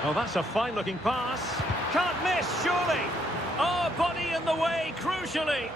Oh, that's a fine-looking pass. Can't miss, surely. Oh, body in the way, crucially.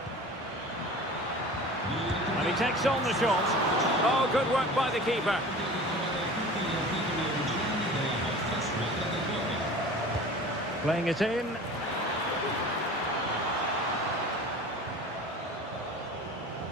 And he takes on the shot. Oh, good work by the keeper. Playing it in.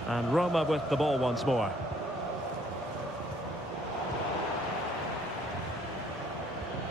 And Roma with the ball once more.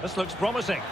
This looks promising.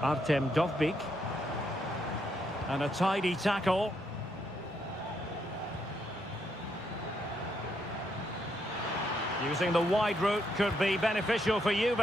Artem Dovbyk. And a tidy tackle. Using the wide route could be beneficial for Juve.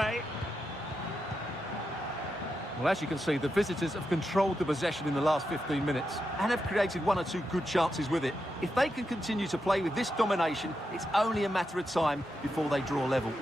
Well, as you can see, the visitors have controlled the possession in the last 15 minutes and have created one or two good chances with it. If they can continue to play with this domination, it's only a matter of time before they draw level.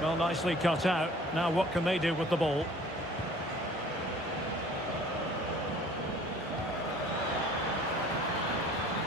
Well, nicely cut out. Now what can they do with the ball?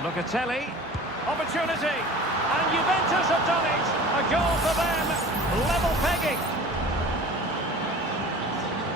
Locatelli. Opportunity. And Juventus have done it. A goal for them. Level pegging.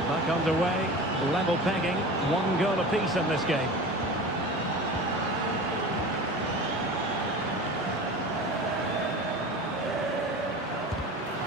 Back underway. Level pegging. One goal apiece in this game.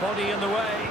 Body in the way.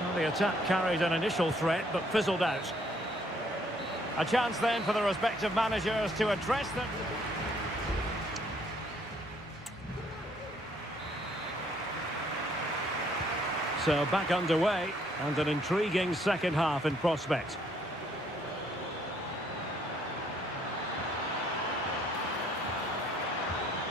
Well, the attack carried an initial threat but fizzled out. A chance then for the respective managers to address them. So back underway and an intriguing second half in prospect.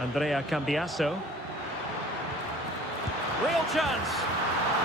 Andrea Cambiasso. Real chance.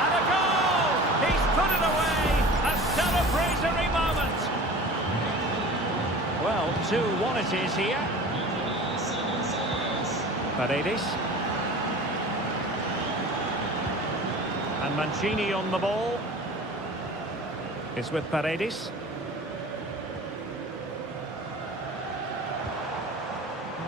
And a goal! He's put it away! A celebratory moment! Well, 2-1 it is here. Paredes. And Mancini on the ball. It's with Paredes.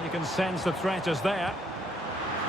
You can sense the threat is there.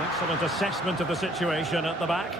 Excellent assessment of the situation at the back.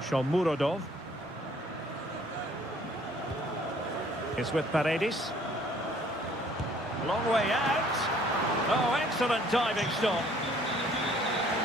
Shomurodov. It's with Paredes. Long way out. Oh, excellent diving stop.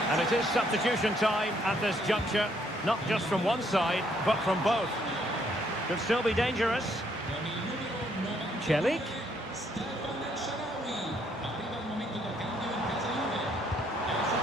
And it is substitution time at this juncture. Not just from one side, but from both. Could still be dangerous. Celik.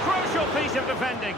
Crucial piece of defending.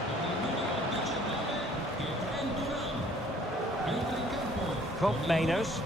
Koopmeiners.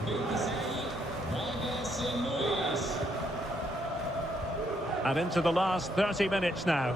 And into the last 30 minutes now.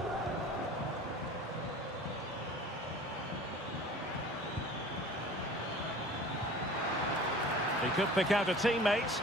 He could pick out a teammate.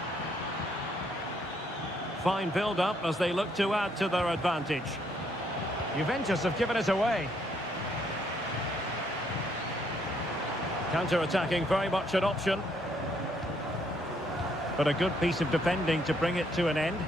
Fine build-up as they look to add to their advantage. Juventus have given it away. Counter-attacking very much an option. But a good piece of defending to bring it to an end.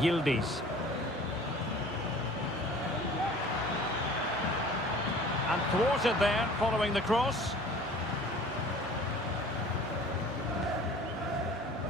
Yildiz. And thwarted there, following the cross.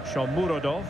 Shomurodov.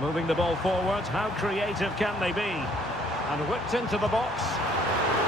Moving the ball forward. How creative can they be? And whipped into the box.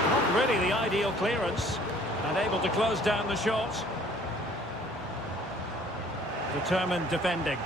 Not really the ideal clearance. And able to close down the shot. Determined defending.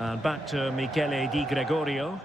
And back to Michele Di Gregorio.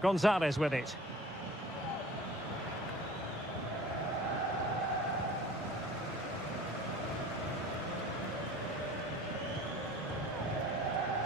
Gonzalez with it.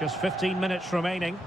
Just 15 minutes remaining.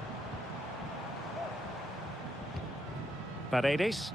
Paredes.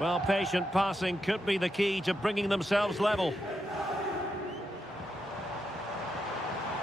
Well, patient passing could be the key to bringing themselves level.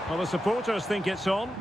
Well, the supporters think it's on.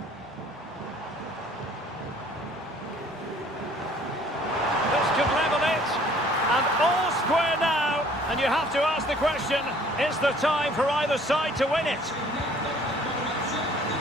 And you have to ask the question, is there time for either side to win it?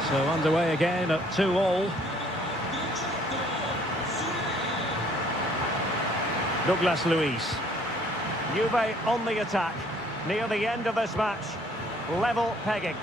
So underway again at 2-2. Douglas Luiz. Juve on the attack. Near the end of this match. Level pegging.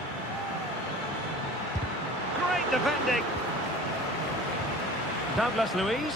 Great defending. Douglas Luiz.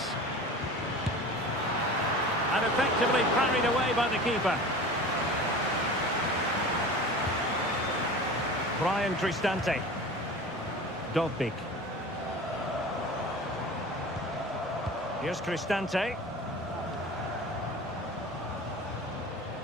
And effectively parried away by the keeper. Brian Cristante. Dovbik. Here's Cristante.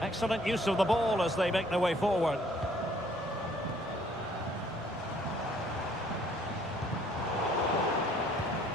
Excellent use of the ball as they make their way forward.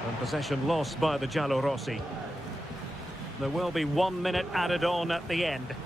And possession lost by the Giallorossi. There will be 1 minute added on at the end.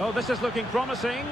Oh, this is looking promising.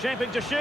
Shaping to shoot.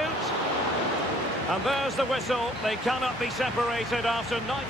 And there's the whistle. They cannot be separated after 90.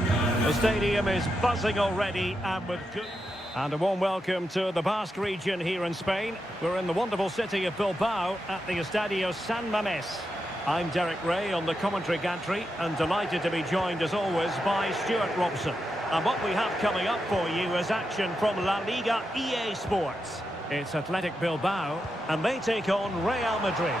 The stadium is buzzing already and with good... And a warm welcome to the Basque region here in Spain. We're in the wonderful city of Bilbao at the Estadio San Mamés. I'm Derek Ray on the commentary gantry and delighted to be joined as always by Stuart Robson. And what we have coming up for you is action from La Liga EA Sports. It's Athletic Bilbao and they take on Real Madrid.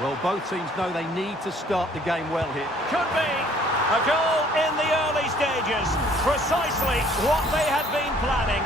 Well, both teams know they need to start the game well here. Could be a goal in the early stages. Precisely what they had been planning.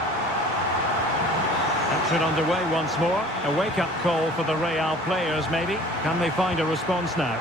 Action underway once more. A wake-up call for the Real players, maybe. Can they find a response now?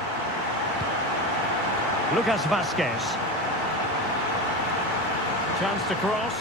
Lucas Vázquez. Chance to cross.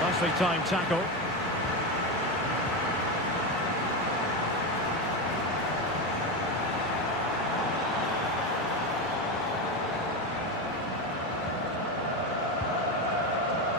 Nicely timed tackle.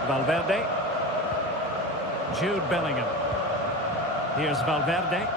Valverde. Jude Bellingham. Here's Valverde.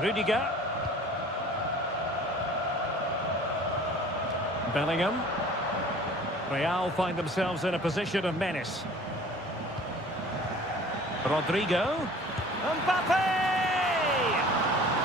Rudiger. Bellingham. Real find themselves in a position of menace. Rodrigo. Mbappe!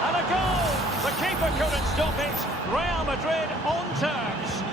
And a goal! The keeper couldn't stop it. Real Madrid on terms.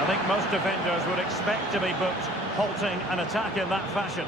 I think most defenders would expect to be booked, halting an attack in that fashion.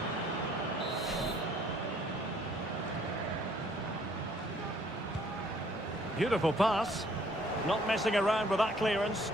Beautiful pass. Not messing around with that clearance.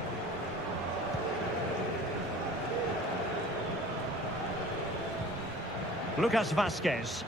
Lucas Vazquez.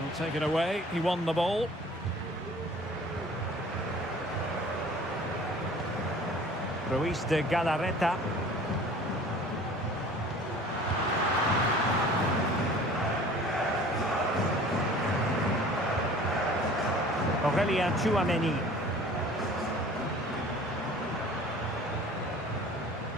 Well, taken away. He won the ball. Ruiz de Galarreta. Aurelien Tchouameni.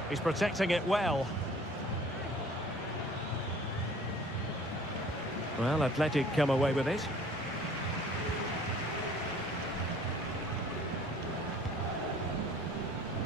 He's protecting it well. Well, Athletic come away with it.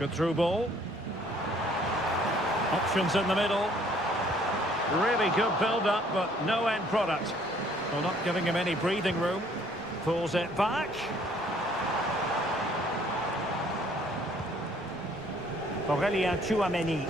Good through ball. Options in the middle. Really good build-up, but no end product. Well, not giving him any breathing room. Pulls it back. Aurelien Tchouameni.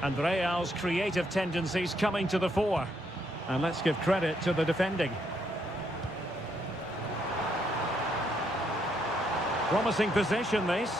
And Real's creative tendencies coming to the fore. And let's give credit to the defending. Promising possession, this.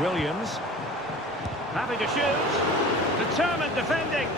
Williams. Happy to shoot. Determined defending.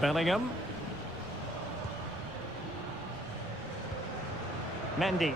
Bellingham. Mendy.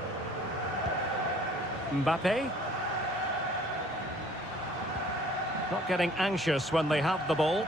Mbappe. Not getting anxious when they have the ball.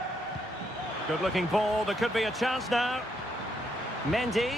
Good looking ball. There could be a chance now. Mendy.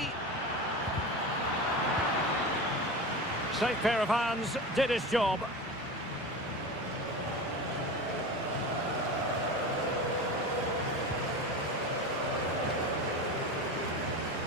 Safe pair of hands. Did his job.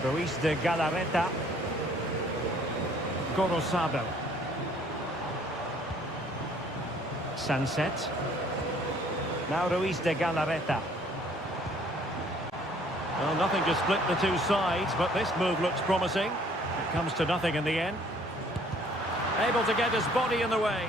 Ruiz de Galarreta. Gorosabel. Sunset. Now Ruiz de Galarreta. Well, nothing to split the two sides, but this move looks promising. It comes to nothing in the end. Able to get his body in the way.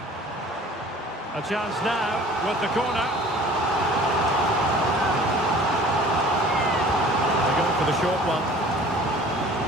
A chance now with the corner. They go for the short one.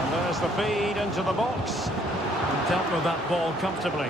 And there's the feed into the box. And dealt with that ball comfortably.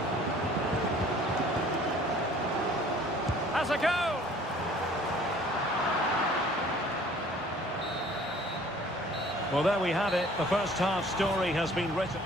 Has a go! Well, there we have it. The first half story has been written.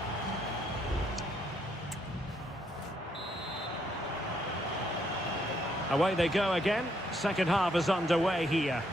Away they go again. Second half is underway here.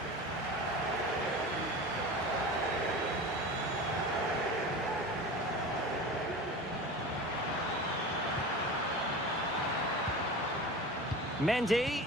Mendy.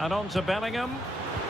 And on to Bellingham.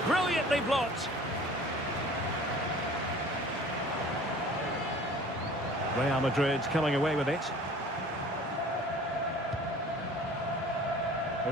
Brilliantly blocked. Real Madrid's coming away with it.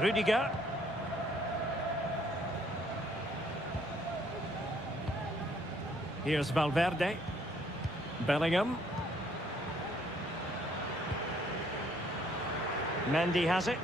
Rudiger. Here's Valverde. Bellingham. Mendy has it.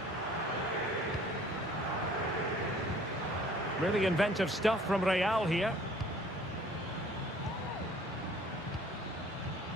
Really inventive stuff from Real here.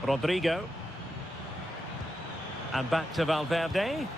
Rodrigo. And back to Valverde.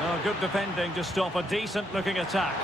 Oh, good defending to stop a decent-looking attack.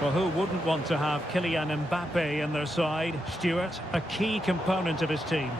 Well, who wouldn't want to have Kylian Mbappe in their side? Stuart, a key component of his team.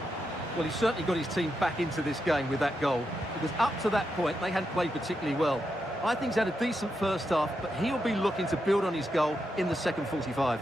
Well, he's certainly got his team back into this game with that goal, because up to that point, they hadn't played particularly well. I think he's had a decent first half, but he'll be looking to build on his goal in the second 45.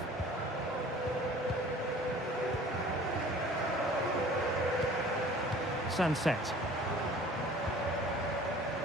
sunset.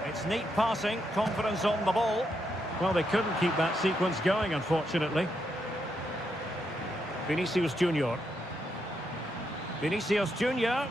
It's neat passing, confidence on the ball. Well, they couldn't keep that sequence going, unfortunately. Vinicius Junior. Vinicius Junior.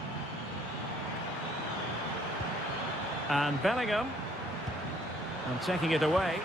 And Bellingham. And taking it away.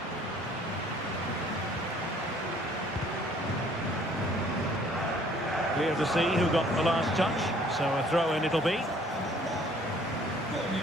Clear to see who got the last touch. So a throw-in it'll be.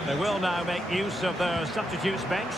They will now make use of their substitutes bench.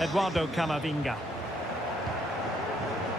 Eduardo Camavinga.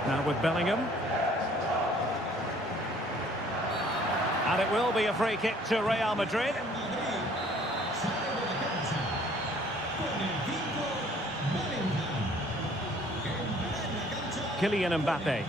Now with Bellingham. And it will be a free kick to Real Madrid. Kylian Mbappe.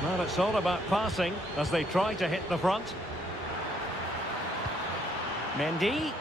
Well, it's all about passing as they try to hit the front. Mendy.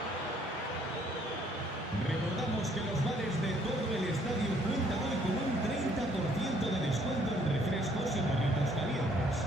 Recordamos que los bares de todo el estadio cuentan hoy con un 30% de descuento en refrescos y burritos calientes.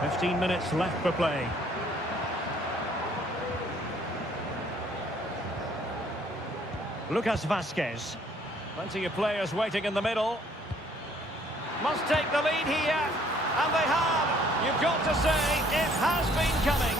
"15 minutes left for play. Lucas Vazquez. Plenty of players waiting in the middle. Must take the lead here. And they have. You've got to say, it has been coming.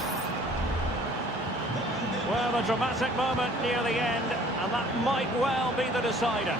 Well, a dramatic moment near the end, and that might well be the decider.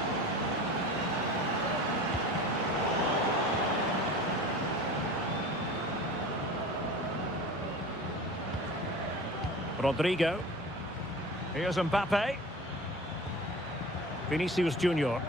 Rodrigo. Here's Mbappe. Vinicius Junior.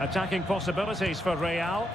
Attacking possibilities for Real.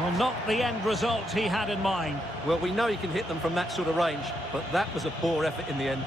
Well, not the end result he had in mind. Well, we know he can hit them from that sort of range, but that was a poor effort in the end.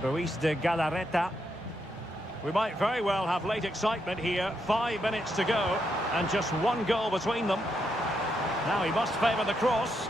Ruiz de Galarreta. We might very well have late excitement here. 5 minutes to go, and just one goal between them. Now he must favour the cross.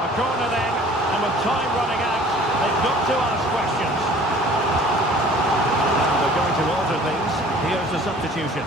A corner then, and with time running out, they've got to ask questions. And they're going to alter things. Here's the substitution.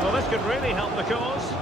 Well, this could really help the cause.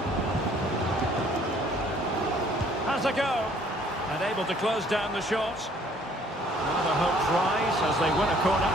Has a go, and able to close down the shot. Now the hopes rise as they win a corner.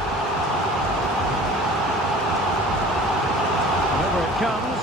Whenever it comes,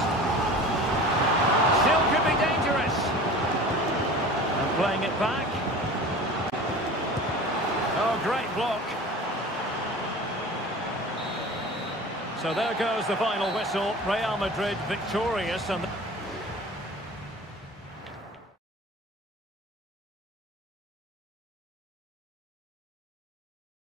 still could be dangerous. And playing it back. Oh, great block. So there goes the final whistle. Real Madrid victorious, and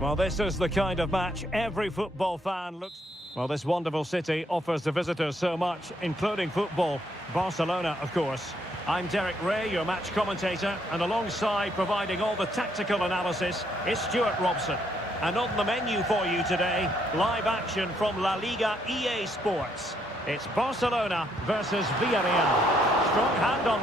Well, this is the kind of match every football fan looks... Well, this wonderful city offers the visitors so much, including football. Barcelona, of course. I'm Derek Ray, your match commentator, and alongside providing all the tactical analysis is Stuart Robson. And on the menu for you today, live action from La Liga EA Sports. It's Barcelona versus Villarreal. Strong hand on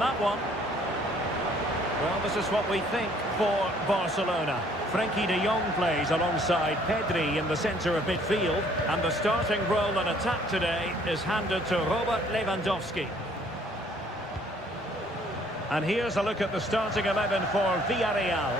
that one. Well, this is what we think for Barcelona. Frenkie de Jong plays alongside Pedri in the centre of midfield, and the starting role in attack today is handed to Robert Lewandowski. And here's a look at the starting 11 for Villarreal.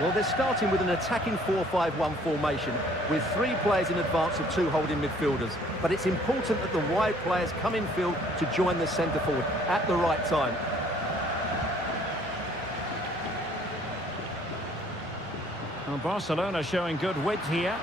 Well, they're starting with an attacking 4-5-1 formation with 3 players in advance of 2 holding midfielders. But it's important that the wide players come in field to join the centre forward at the right time. Well, Barcelona showing good width here.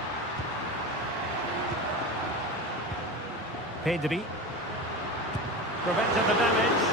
Pedri. Prevented the damage.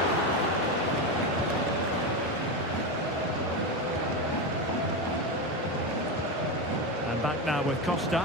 And back now with Costa.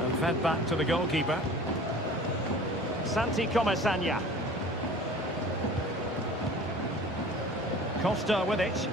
And fed back to the goalkeeper. Santi Comesaña. Costa with it.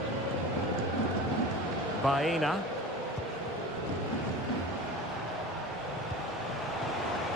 Baena.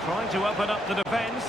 Trying to open up the defence.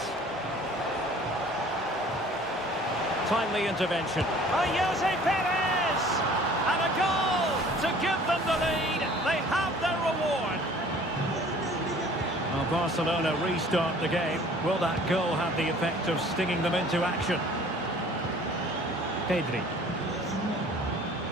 Timely intervention. Jose Perez! And a goal to give them the lead. They have their reward. Well, Barcelona restart the game. Will that goal have the effect of stinging them into action? Pedri.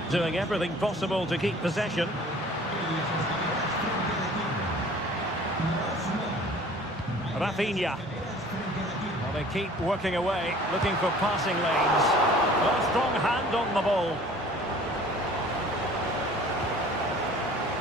Doing everything possible to keep possession. Rafinha. Well, they keep working away, looking for passing lanes. A strong hand on the ball.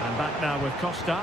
And back now with Costa.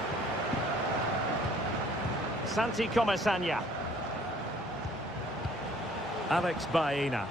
Santi Comesaña. Alex Baena.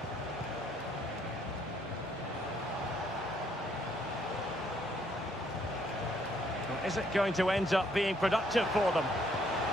Is it going to end up being productive for them?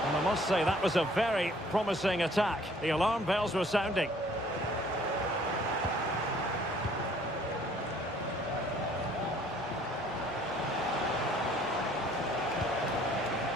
And I must say that was a very promising attack. The alarm bells were sounding.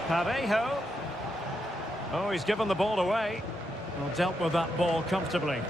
Parejo. Oh, he's given the ball away. Well, dealt with that ball comfortably.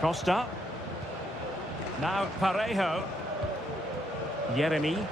Costa. Now Parejo. Yeremy.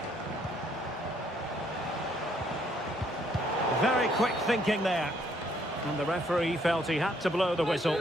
Very quick thinking there. And the referee felt he had to blow the whistle.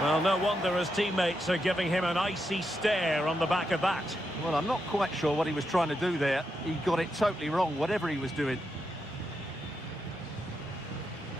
Well, no wonder his teammates are giving him an icy stare on the back of that. Well, I'm not quite sure what he was trying to do there. He got it totally wrong, whatever he was doing.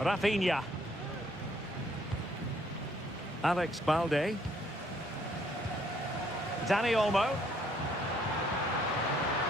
Rafinha. Alex Balde. Dani Olmo.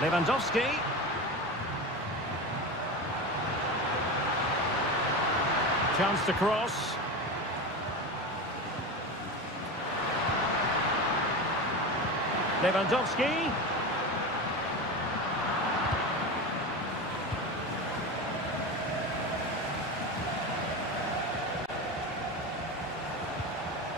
Lewandowski. Chance to cross. Lewandowski.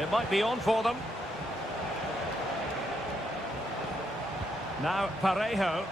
It might be on for them. Now Parejo.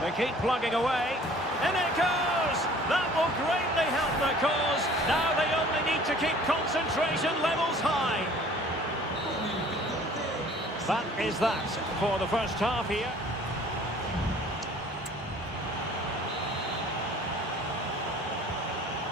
They keep plugging away. And it goes! That will greatly help their cause. Now they only need to keep concentration levels high. That is that for the first half here.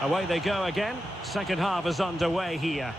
Away they go again. Second half is underway here.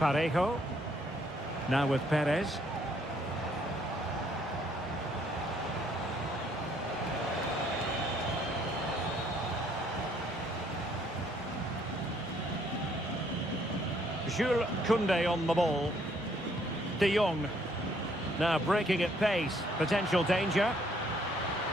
Parejo. Now with Perez. Jules Koundé on the ball. De Jong. Now breaking at pace. Potential danger.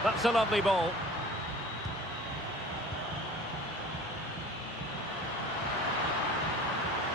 That's a lovely ball.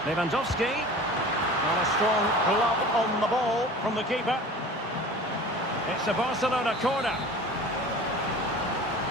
Lewandowski. And a strong glove on the ball from the keeper. It's a Barcelona corner.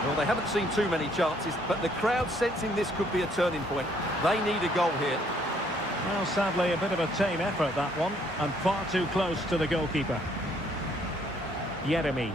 Well, they haven't seen too many chances, but the crowd sensing this could be a turning point. They need a goal here. Well, sadly, a bit of a tame effort, that one, and far too close to the goalkeeper. Yeremy.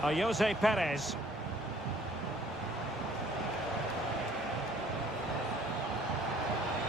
Jose Perez.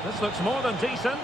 This looks more than decent.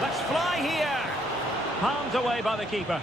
Let's fly here. Palmed away by the keeper.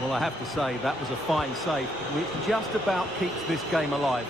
Well, I have to say, that was a fine save, which just about keeps this game alive.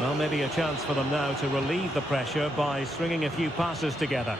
Well, maybe a chance for them now to relieve the pressure by stringing a few passes together.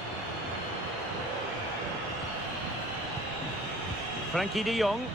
Frankie de Jong.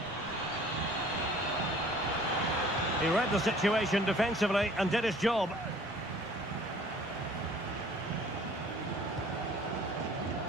He read the situation defensively and did his job.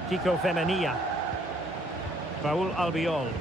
Kiko Femenia. Raul Albiol.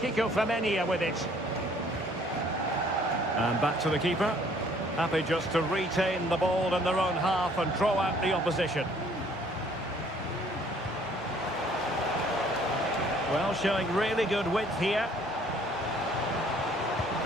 Kiko Femenia with it. And back to the keeper. Happy just to retain the ball in their own half and throw out the opposition. Well, showing really good width here.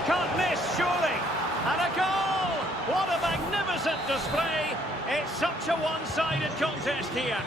Can't miss, surely. And a goal! What a magnificent display. It's such a one-sided contest here.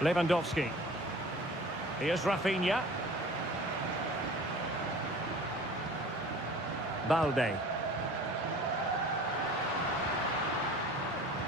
Lewandowski. Here's Rafinha. Balde.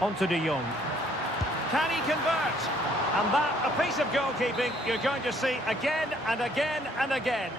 On to De Jong. Can he convert? And that, a piece of goalkeeping you're going to see again and again and again.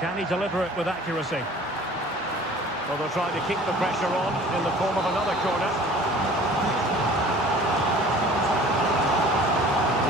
Can he deliver it with accuracy? Well, they'll try to keep the pressure on in the form of another corner.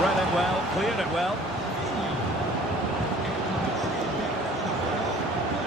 Read it well, cleared it well.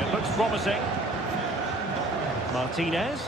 It looks promising. Martinez.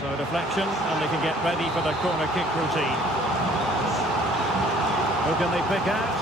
So deflection, and they can get ready for the corner kick routine. Who can they pick out?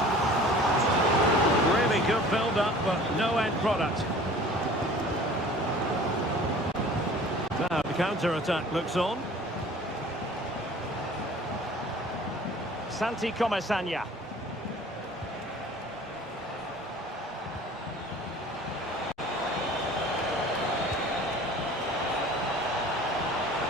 Really good build-up, but no end product. Now the counter-attack looks on. Santi Comesaña.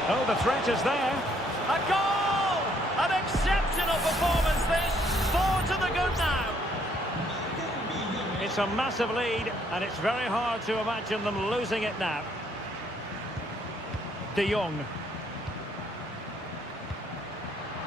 Oh, the threat is there. A goal! An exceptional performance this. 4 to the good now. It's a massive lead, and it's very hard to imagine them losing it now. De Jong.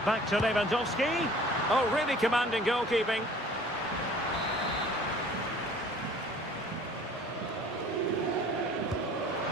Back to Lewandowski. Oh, really commanding goalkeeping.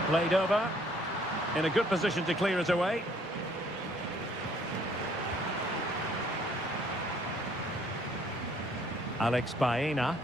Played over. In a good position to clear it away. Alex Baena.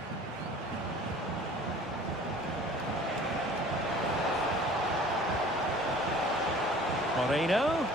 Moreno.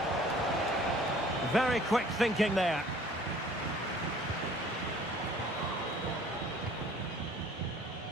Very quick thinking there.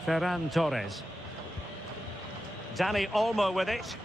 Ferran Torres. Dani Olmo with it.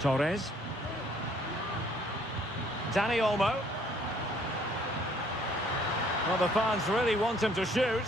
Torres. Dani Olmo. Well, the fans really want him to shoot.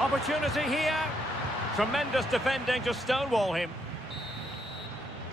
Opportunity here. Tremendous defending to stonewall him.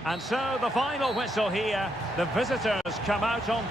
And so the final whistle here. The visitors come out on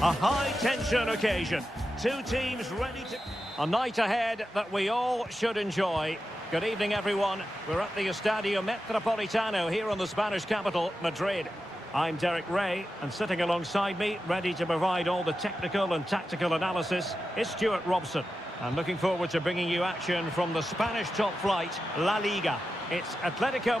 A high-tension occasion. Two teams ready to... A night ahead that we all should enjoy. Good evening, everyone. We're at the Estadio Metropolitano here in the Spanish capital, Madrid. I'm Derek Ray, and sitting alongside me, ready to provide all the technical and tactical analysis, is Stuart Robson. I'm looking forward to bringing you action from the Spanish top flight, La Liga. It's Atletico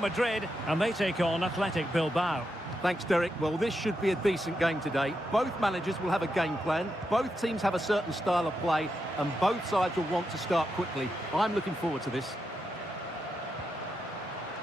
Madrid, and they take on Athletic Bilbao. Thanks, Derek. Well, this should be a decent game today. Both managers will have a game plan. Both teams have a certain style of play, and both sides will want to start quickly. I'm looking forward to this.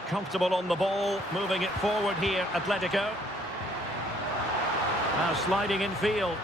Comfortable on the ball, moving it forward here, Atletico. Now sliding in field.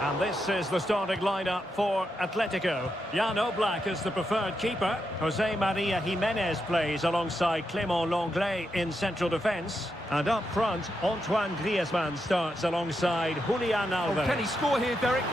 And this is the starting lineup for Atletico. Jan Oblak is the preferred keeper. Jose Maria Jimenez plays alongside Clément Lenglet in central defence. And up front, Antoine Griezmann starts alongside Julian Alvarez. Oh, can he score here, Derek?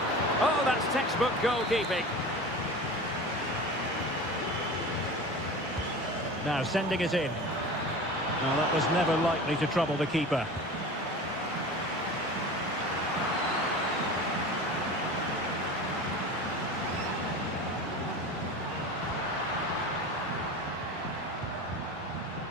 Oh, that's textbook goalkeeping. Now sending it in. Now that was never likely to trouble the keeper.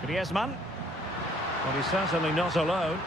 Griezmann. Well, he's certainly not alone.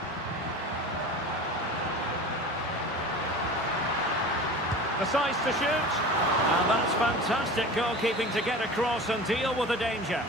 Decides to shoot. And that's fantastic goalkeeping to get across and deal with the danger.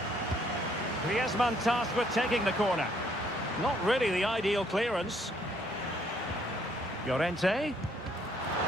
Griezmann tasked with taking the corner. Not really the ideal clearance. Llorente.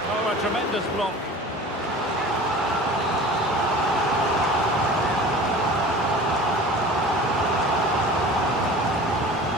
Oh, a tremendous block.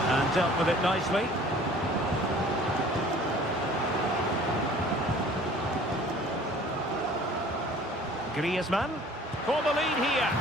And dealt with it nicely. Griezmann for the lead here.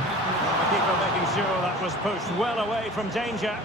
The keeper making sure that was pushed well away from danger.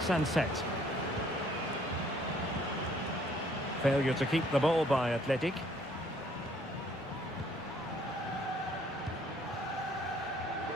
Sunset. Failure to keep the ball by Athletic.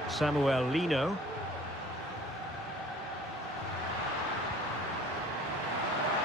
Samuel Lino.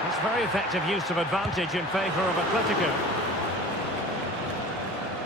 That's very effective use of advantage in favour of Atletico.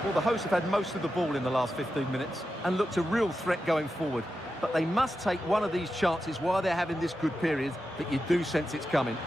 Well, the hosts have had most of the ball in the last 15 minutes and looked a real threat going forward. But they must take one of these chances while they're having this good period that you do sense it's coming.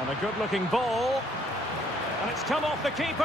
And a good-looking ball. And it's come off the keeper.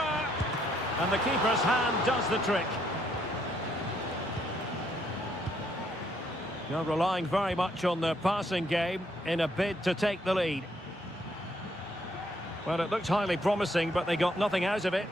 And the keeper's hand does the trick. You're relying very much on their passing game in a bid to take the lead. Well, it looked highly promising, but they got nothing out of it.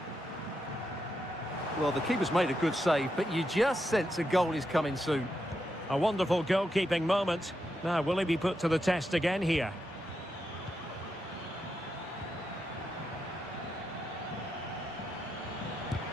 Well, the keeper's made a good save, but you just sense a goal is coming soon. A wonderful goalkeeping moment. Now, will he be put to the test again here?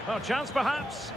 Oh, chance perhaps.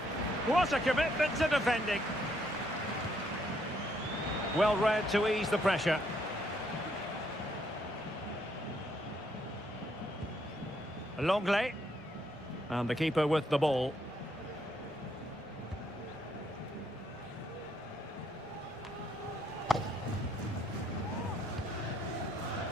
What a commitment to defending. Well read to ease the pressure. Lenglet. And the keeper with the ball.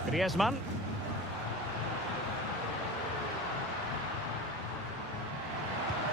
Griezmann.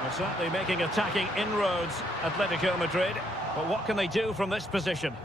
Well, certainly making attacking inroads, Atletico Madrid. But what can they do from this position?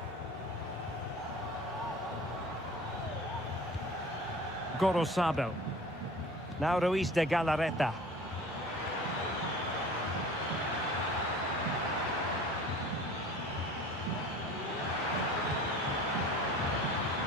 Gorosabel. Now Ruiz de Galarreta.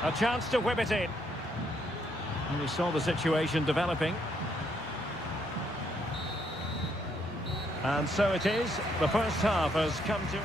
A chance to whip it in. And we saw the situation developing. And so it is. The first half has come to...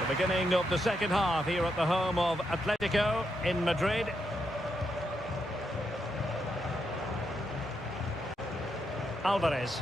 The beginning of the second half here at the home of Atletico in Madrid. Alvarez.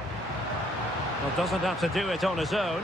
Well, doesn't have to do it on his own.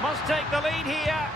Must take the lead here.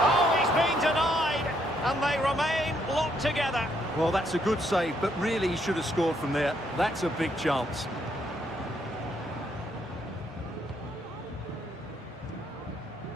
Oh, he's been denied. And they remain locked together. Well, that's a good save, but really he should have scored from there. That's a big chance.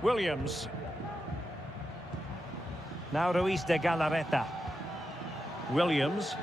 Williams. Now Ruiz de Galarreta. Williams.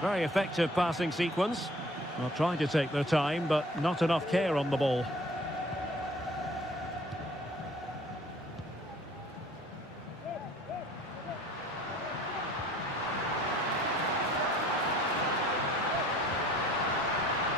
Very effective passing sequence. Well, trying to take their time, but not enough care on the ball.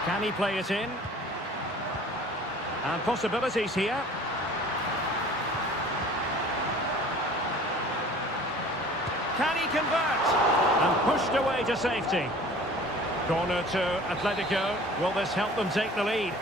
Can he play it in? And possibilities here. Can he convert? And pushed away to safety. Corner to Atletico. Will this help them take the lead?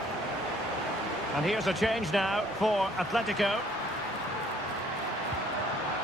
And here's a change now for Atletico.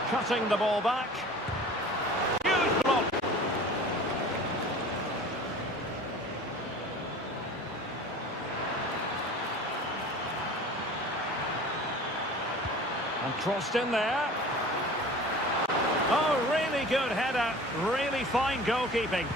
Cutting the ball back. Huge block. And crossed in there. Oh, really good header. Really fine goalkeeping.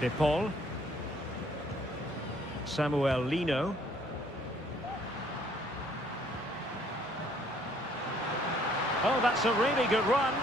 De Paul. Samuel Lino. Oh, that's a really good run.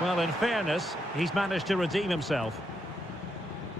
Well, in fairness, he's managed to redeem himself.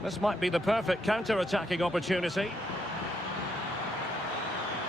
This might be the perfect counter-attacking opportunity.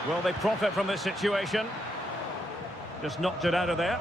Will they profit from this situation? Just knocked it out of there.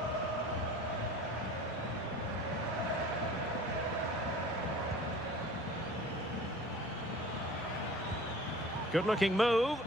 Good-looking move.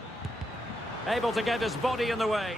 Able to get his body in the way.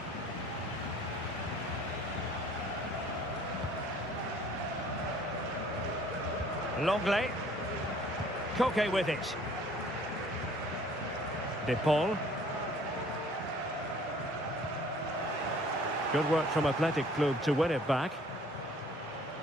Longley. Koke with it. De Paul. Good work from Athletic Club to win it back.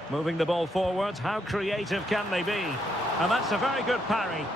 Moving the ball forward. How creative can they be? And that's a very good parry.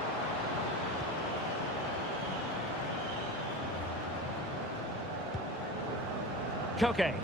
Koke.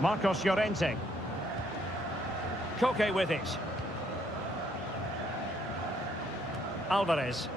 Marcos Llorente. Koke with it. Alvarez.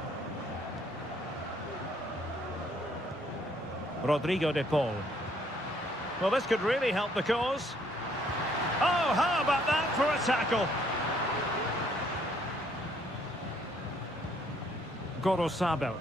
Rodrigo de Paul. Well, this could really help the cause. Oh, how about that for a tackle? Gorosabel.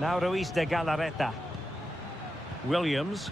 Now Ruiz de Galarreta. Williams.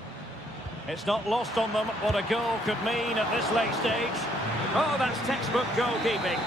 It's not lost on them what a goal could mean at this late stage. Oh, that's textbook goalkeeping.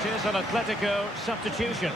It is an Atletico substitution.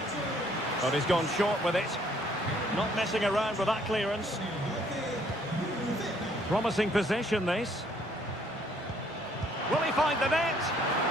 But he's gone short with it. Not messing around with that clearance. Promising possession, this. Will he find the net?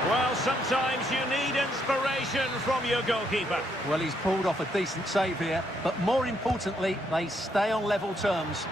Well, sometimes you need inspiration from your goalkeeper. Well, he's pulled off a decent save here, but more importantly, they stay on level terms.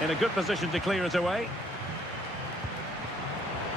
In a good position to clear it away.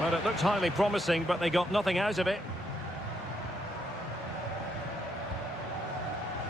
Well, it looked highly promising, but they got nothing out of it.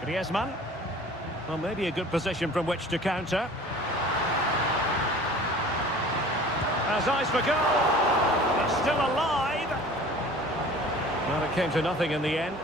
Griezmann. Well, maybe a good position from which to counter. Has eyes for goal. It's still alive. Well, it came to nothing in the end.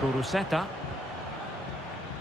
Kuruseta.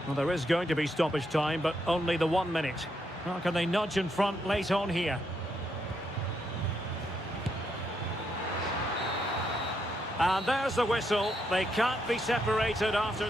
Well, there is going to be stoppage time, but only the 1 minute. How can they nudge in front late on here? And there's the whistle. They can't be separated after...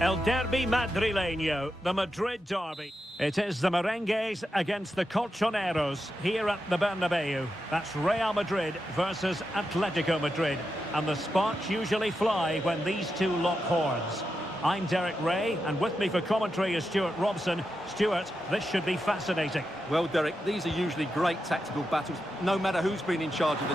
El Derby Madrileño, the Madrid derby. It is the Merengues against the Colchoneros here at the Bernabeu. That's Real Madrid versus Atletico Madrid. And the sparks usually fly when these two lock horns. I'm Derek Ray, and with me for commentary is Stuart Robson. Stuart, this should be fascinating. Well, Derek, these are usually great tactical battles, no matter who's been in charge of the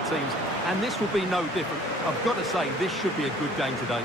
teams. And this will be no different. I've got to say, this should be a good game today.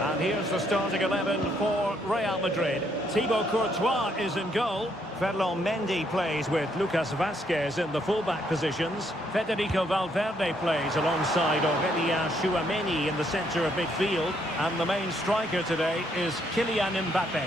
And here's the starting 11 for Real Madrid. Thibaut Courtois is in goal. Ferland Mendy plays with Lucas Vazquez in the fullback positions. Federico Valverde plays alongside Aurélien Tchouameni in the centre of midfield. And the main striker today is Kylian Mbappé.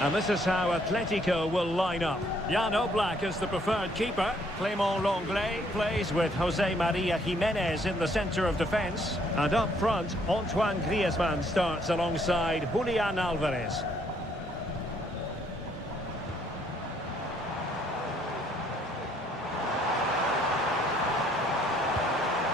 And this is how Atletico will line up. Jan Oblak is the preferred keeper. Clément Lenglet plays with José María Jiménez in the centre of defence. And up front, Antoine Griezmann starts alongside Julián Álvarez.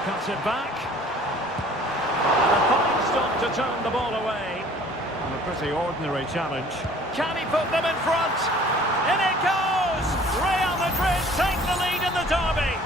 Cuts it back. And a fine stop to turn the ball away. And a pretty ordinary challenge. Can he put them in front? In it goes! Real Madrid take the lead in the derby.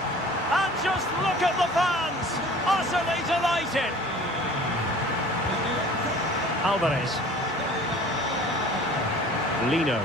And just look at the fans, utterly delighted. Álvarez. Lino.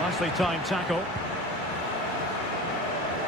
Nicely timed tackle.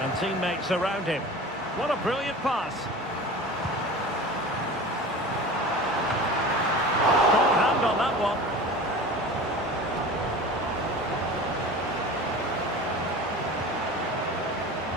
And teammates around him. What a brilliant pass. Strong hand on that one.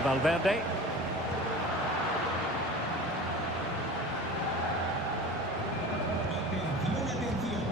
Valverde. Atención, atención.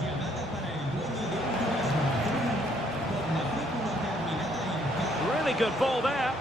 Llamada para el dueño de un turismo azul con matrícula terminada en Really good ball there.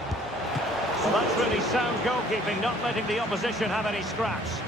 Well, that's really sound goalkeeping, not letting the opposition have any scraps.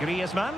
Griezmann.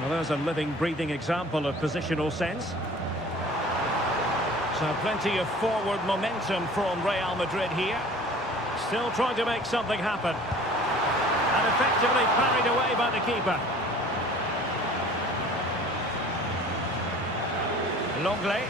Well, there's a living, breathing example of positional sense. So plenty of forward momentum from Real Madrid here. Still trying to make something happen. And effectively parried away by the keeper. Lenglet.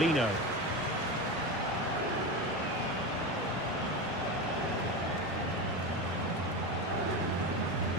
Lino.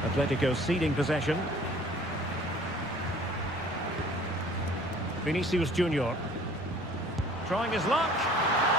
Atletico ceding possession. Vinicius Junior. Trying his luck.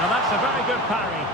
And that's a very good parry.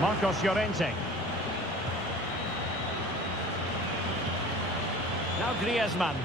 Marcos Llorente. Now Griezmann.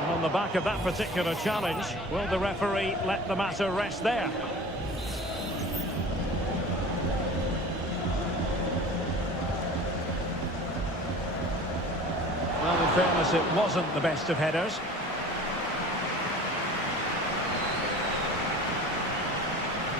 And on the back of that particular challenge, will the referee let the matter rest there? Well, in fairness, it wasn't the best of headers.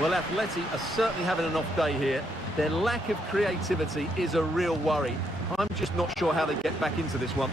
Well, Atleti are certainly having an off day here. Their lack of creativity is a real worry. I'm just not sure how they get back into this one.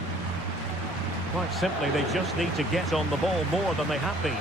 Quite simply, they just need to get on the ball more than they have been.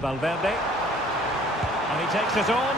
Valverde. And he takes it on.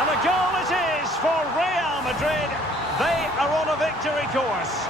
And a goal it is for Real Madrid. They are on a victory course.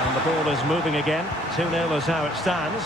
And the ball is moving again. 2-0 is how it stands.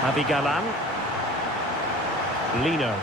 Javi Galan. Lino.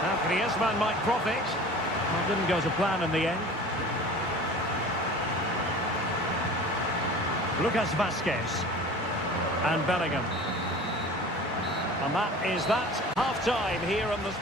Now Griezmann might profit. Well, didn't go to plan in the end. Lucas Vazquez. And Bellingham. And that is that. Half-time here on the...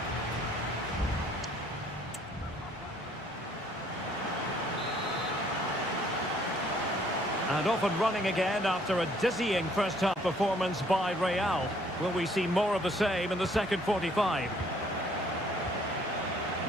And off and running again after a dizzying first-half performance by Real. Will we see more of the same in the second 45?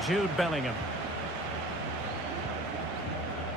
Jude Bellingham.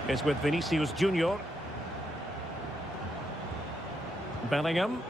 is with Vinicius Junior. Bellingham.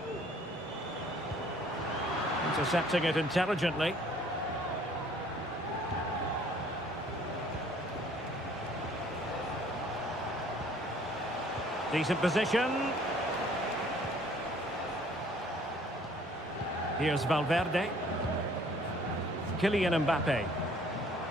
Intercepting it intelligently. Decent position. Here's Valverde. Kylian Mbappe.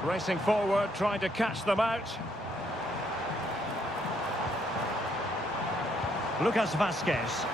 Racing forward, trying to catch them out. Lucas Vazquez.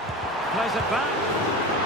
Plays it back.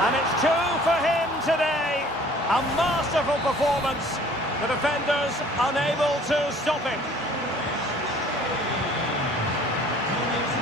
And it's 2 for him today. A masterful performance. The defenders unable to stop him.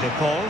De Paul.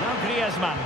Now Griezmann.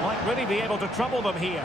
Might really be able to trouble them here.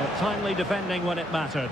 But timely defending when it mattered.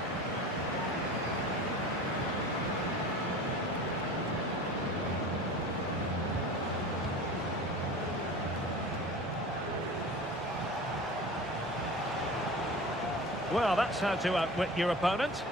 Well, that's how to outwit your opponent.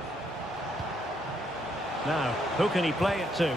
Now, who can he play it to?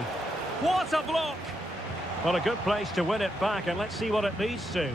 What a block! Well, a good place to win it back, and let's see what it leads to.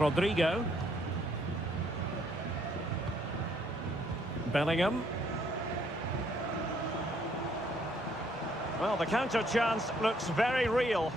Rodrigo. Bellingham. Well, the counter chance looks very real.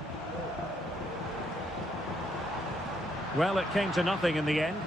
Well, it came to nothing in the end.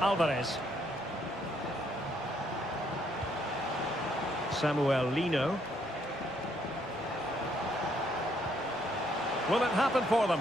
Alvarez. Samuel Lino. Will it happen for them?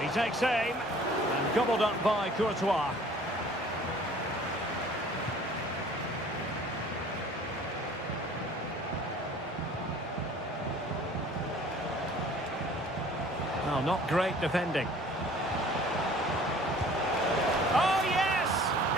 He takes aim and gobbled up by Courtois. Well, not great defending. Oh, yes!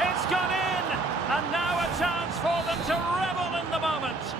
It's gone in! And now a chance for them to revel in the moment.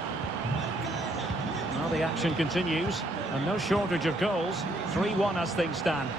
Well, the action continues, and no shortage of goals. 3-1 as things stand.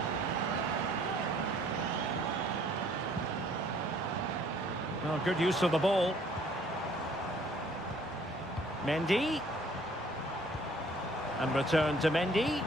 Well, good use of the ball. Mendy. And return to Mendy.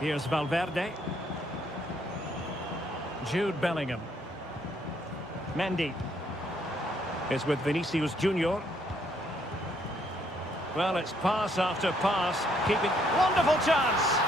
Here's Valverde. Jude Bellingham. Mendy is with Vinicius Junior. Well, it's pass after pass, keeping... Wonderful chance!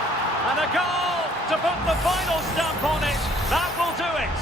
And a goal to put the final stamp on it. That will do it.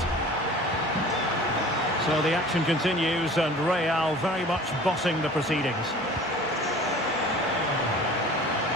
So the action continues, and Real very much bossing the proceedings.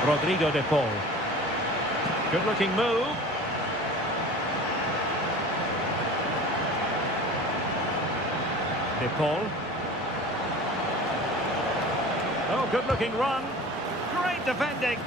Rodrigo de Paul. Good-looking move. De Paul. Oh, good-looking run. Great defending.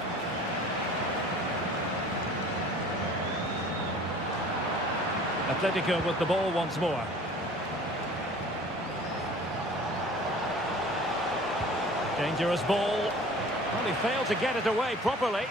Atletico with the ball once more. Dangerous ball. Well, he failed to get it away properly.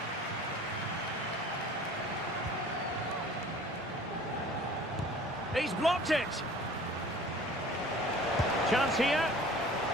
He's blocked it. Chance here.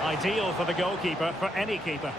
Ideal for the goalkeeper, for any keeper.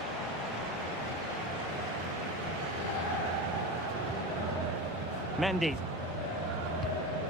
Mendy.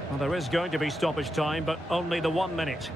Well, there is going to be stoppage time, but only the 1 minute.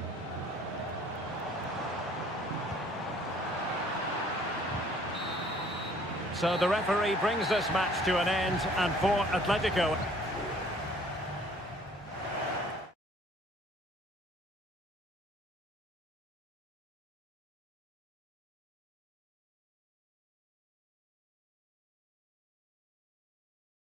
So the referee brings this match to an end, and for Atletico...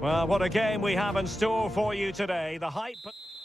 Well, what a game we have in store for you today. The hype,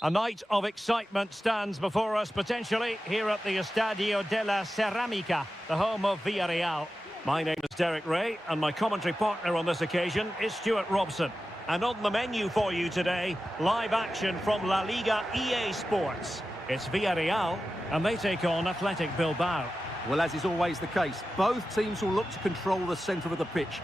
a night of excitement stands before us potentially here at the Estadio de la Ceramica, the home of Villarreal. My name is Derek Ray, and my commentary partner on this occasion is Stuart Robson. And on the menu for you today, live action from La Liga EA Sports. It's Villarreal, and they take on Athletic Bilbao. Well, as is always the case, both teams will look to control the centre of the pitch.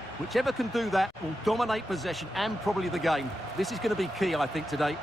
Whichever can do that will dominate possession and probably the game. This is going to be key, I think, today.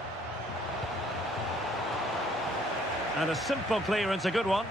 And a simple clearance, a good one.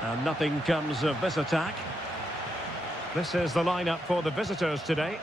And nothing comes of this attack. This is the lineup for the visitors today.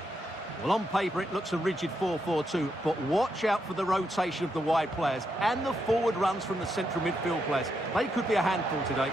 Well, on paper, it looks a rigid 4-4-2, but watch out for the rotation of the wide players and the forward runs from the central midfield players. They could be a handful today.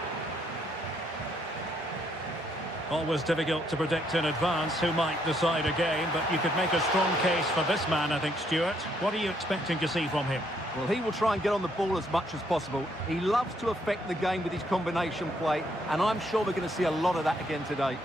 Always difficult to predict in advance who might decide a game, but you could make a strong case for this man, I think, Stuart. What are you expecting to see from him? Well, he will try and get on the ball as much as possible. He loves to affect the game with his combination play, and I'm sure we're going to see a lot of that again today.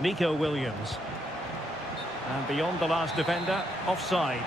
Nico Williams. And beyond the last defender, offside.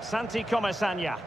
Santi Comesaña.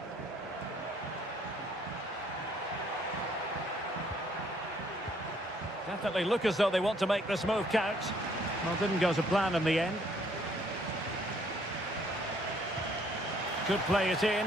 Definitely look as though they want to make this move count. Well, didn't go to plan in the end. Could play it in.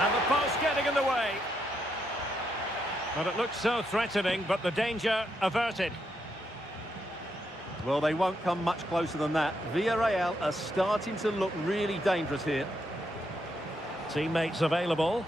And the post getting in the way. But it looks so threatening, but the danger averted. Well, they won't come much closer than that. Villarreal are starting to look really dangerous here. Teammates available.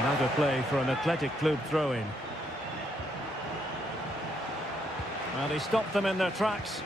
Another play for an Athletic Club throw-in. Well, he stopped them in their tracks.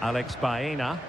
Alex Baena.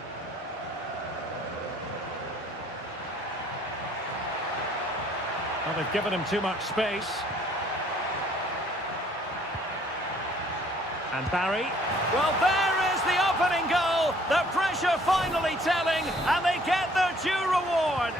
Well, they've given him too much space. And Barry. Well, there is the opening goal. The pressure finally telling, and they get their due reward.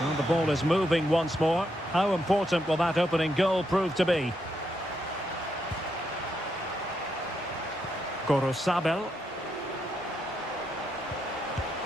Well, the ball is moving once more. How important will that opening goal prove to be? Gorosabel.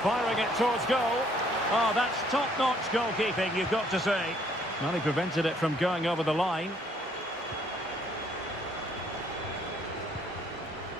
Firing it towards goal. Oh, that's top-notch goalkeeping, you've got to say. Well, he prevented it from going over the line.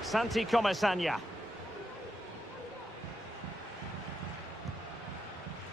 Santi Comesaña.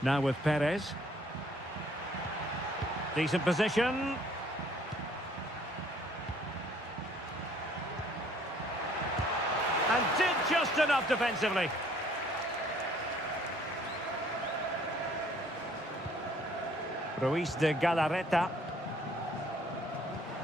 Now with Perez. Decent position. And did just enough defensively. Ruiz de Galarreta.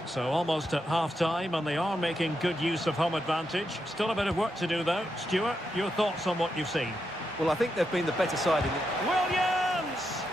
So almost at half-time, and they are making good use of home advantage. Still a bit of work to do, though. Stuart, your thoughts on what you've seen? Well, I think they've been the better side in it. Williams!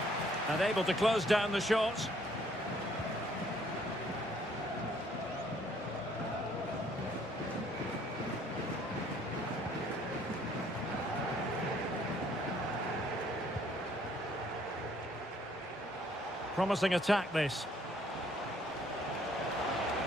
And able to close down the shot. Promising attack, this.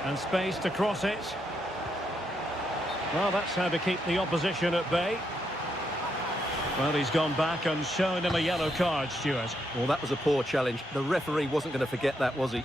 And space to cross it. Well, that's how to keep the opposition at bay. Well, he's gone back and shown him a yellow card, Stuart. Well, that was a poor challenge. The referee wasn't going to forget that, was he?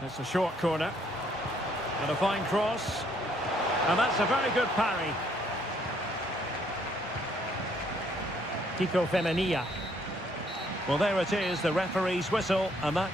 That's a short corner. And a fine cross. And that's a very good parry. Kiko Femenia. Well, there it is, the referee's whistle, and that...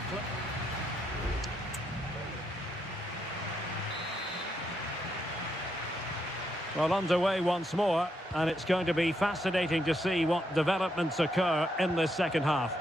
Well, underway once more, and it's going to be fascinating to see what developments occur in this second half.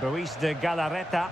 Ruiz de Galarreta.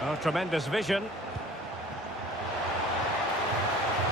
Oh, tremendous vision.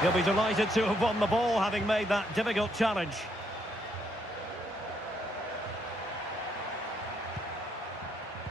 He'll be delighted to have won the ball, having made that difficult challenge.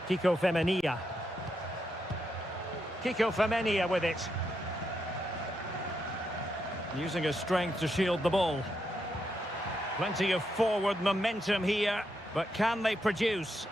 Kiko Femenia. Kiko Femenia with it. Using his strength to shield the ball. Plenty of forward momentum here, but can they produce?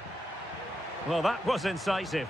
Well, that was incisive.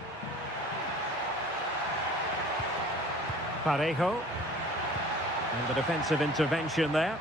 Parejo. And the defensive intervention there.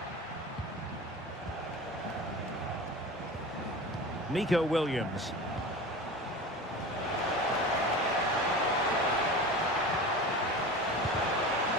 Nico Williams.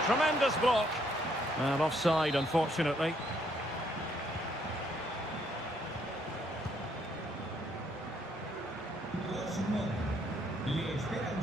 Tremendous block. And offside, unfortunately.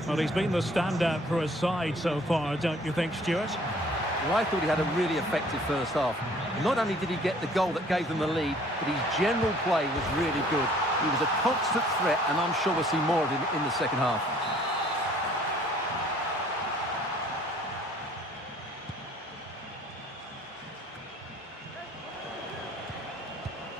Well, he's been the standout for his side so far, don't you think, Stuart? Well, I thought he had a really effective first half. Not only did he get the goal that gave them the lead, but his general play was really good. He was a constant threat, and I'm sure we'll see more of him in the second half.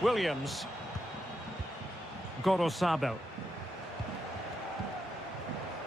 Williams. Gorosabel.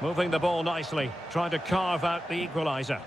Moving the ball nicely, trying to carve out the equaliser.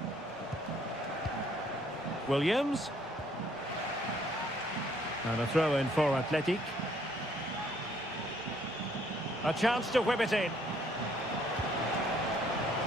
Williams. And a throw in for Athletic. A chance to whip it in.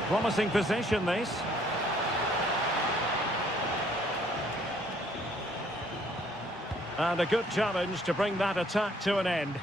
Promising possession, this. And a good challenge to bring that attack to an end.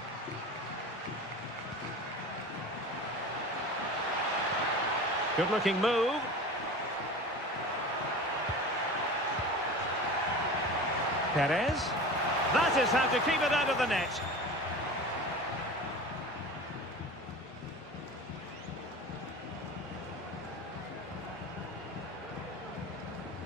Good-looking move. Perez. That is how to keep it out of the net.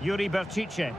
Yuri Berchiche.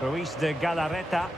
Ruiz de Galarreta.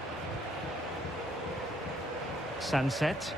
Sunset.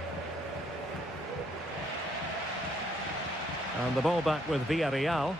And the ball back with Villarreal.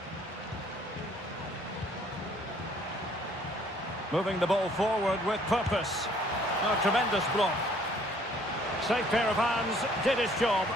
Moving the ball forward with purpose. A tremendous block. Safe pair of hands, did his job.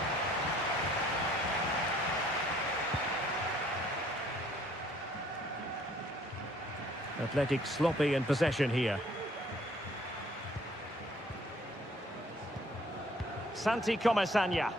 Athletic sloppy in possession here. Santi Comesaña.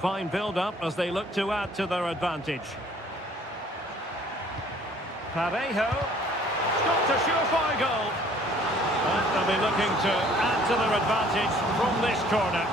Fine build-up as they look to add to their advantage. Parejo. Got a surefire goal. And they'll be looking to add to their advantage from this corner.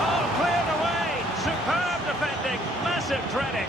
Oh, cleared away. Superb defending. Massive credit.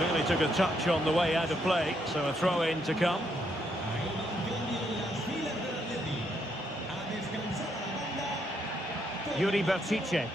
Really took a touch on the way out of play, so a throw-in to come. Yuri Berchiche.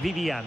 Vivian.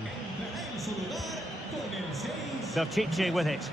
Berchiche with it.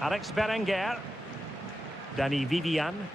Alex Berenguer. Danny Vivian.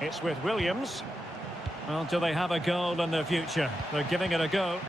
It's with Williams. Well, do they have a goal in their future? They're giving it a go.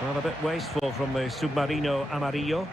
Well, a bit wasteful from the Submarino Amarillo.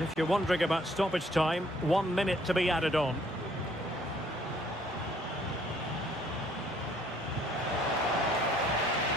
If you're wondering about stoppage time, 1 minute to be added on.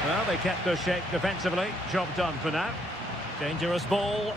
Well, they kept their shape defensively. Job done for now. Dangerous ball.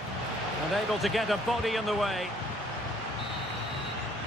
And able to get a body in the way.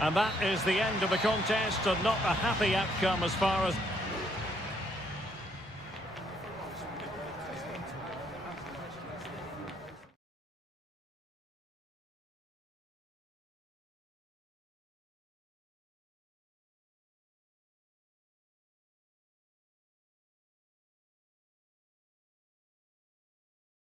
And that is the end of the contest, and not a happy outcome as far as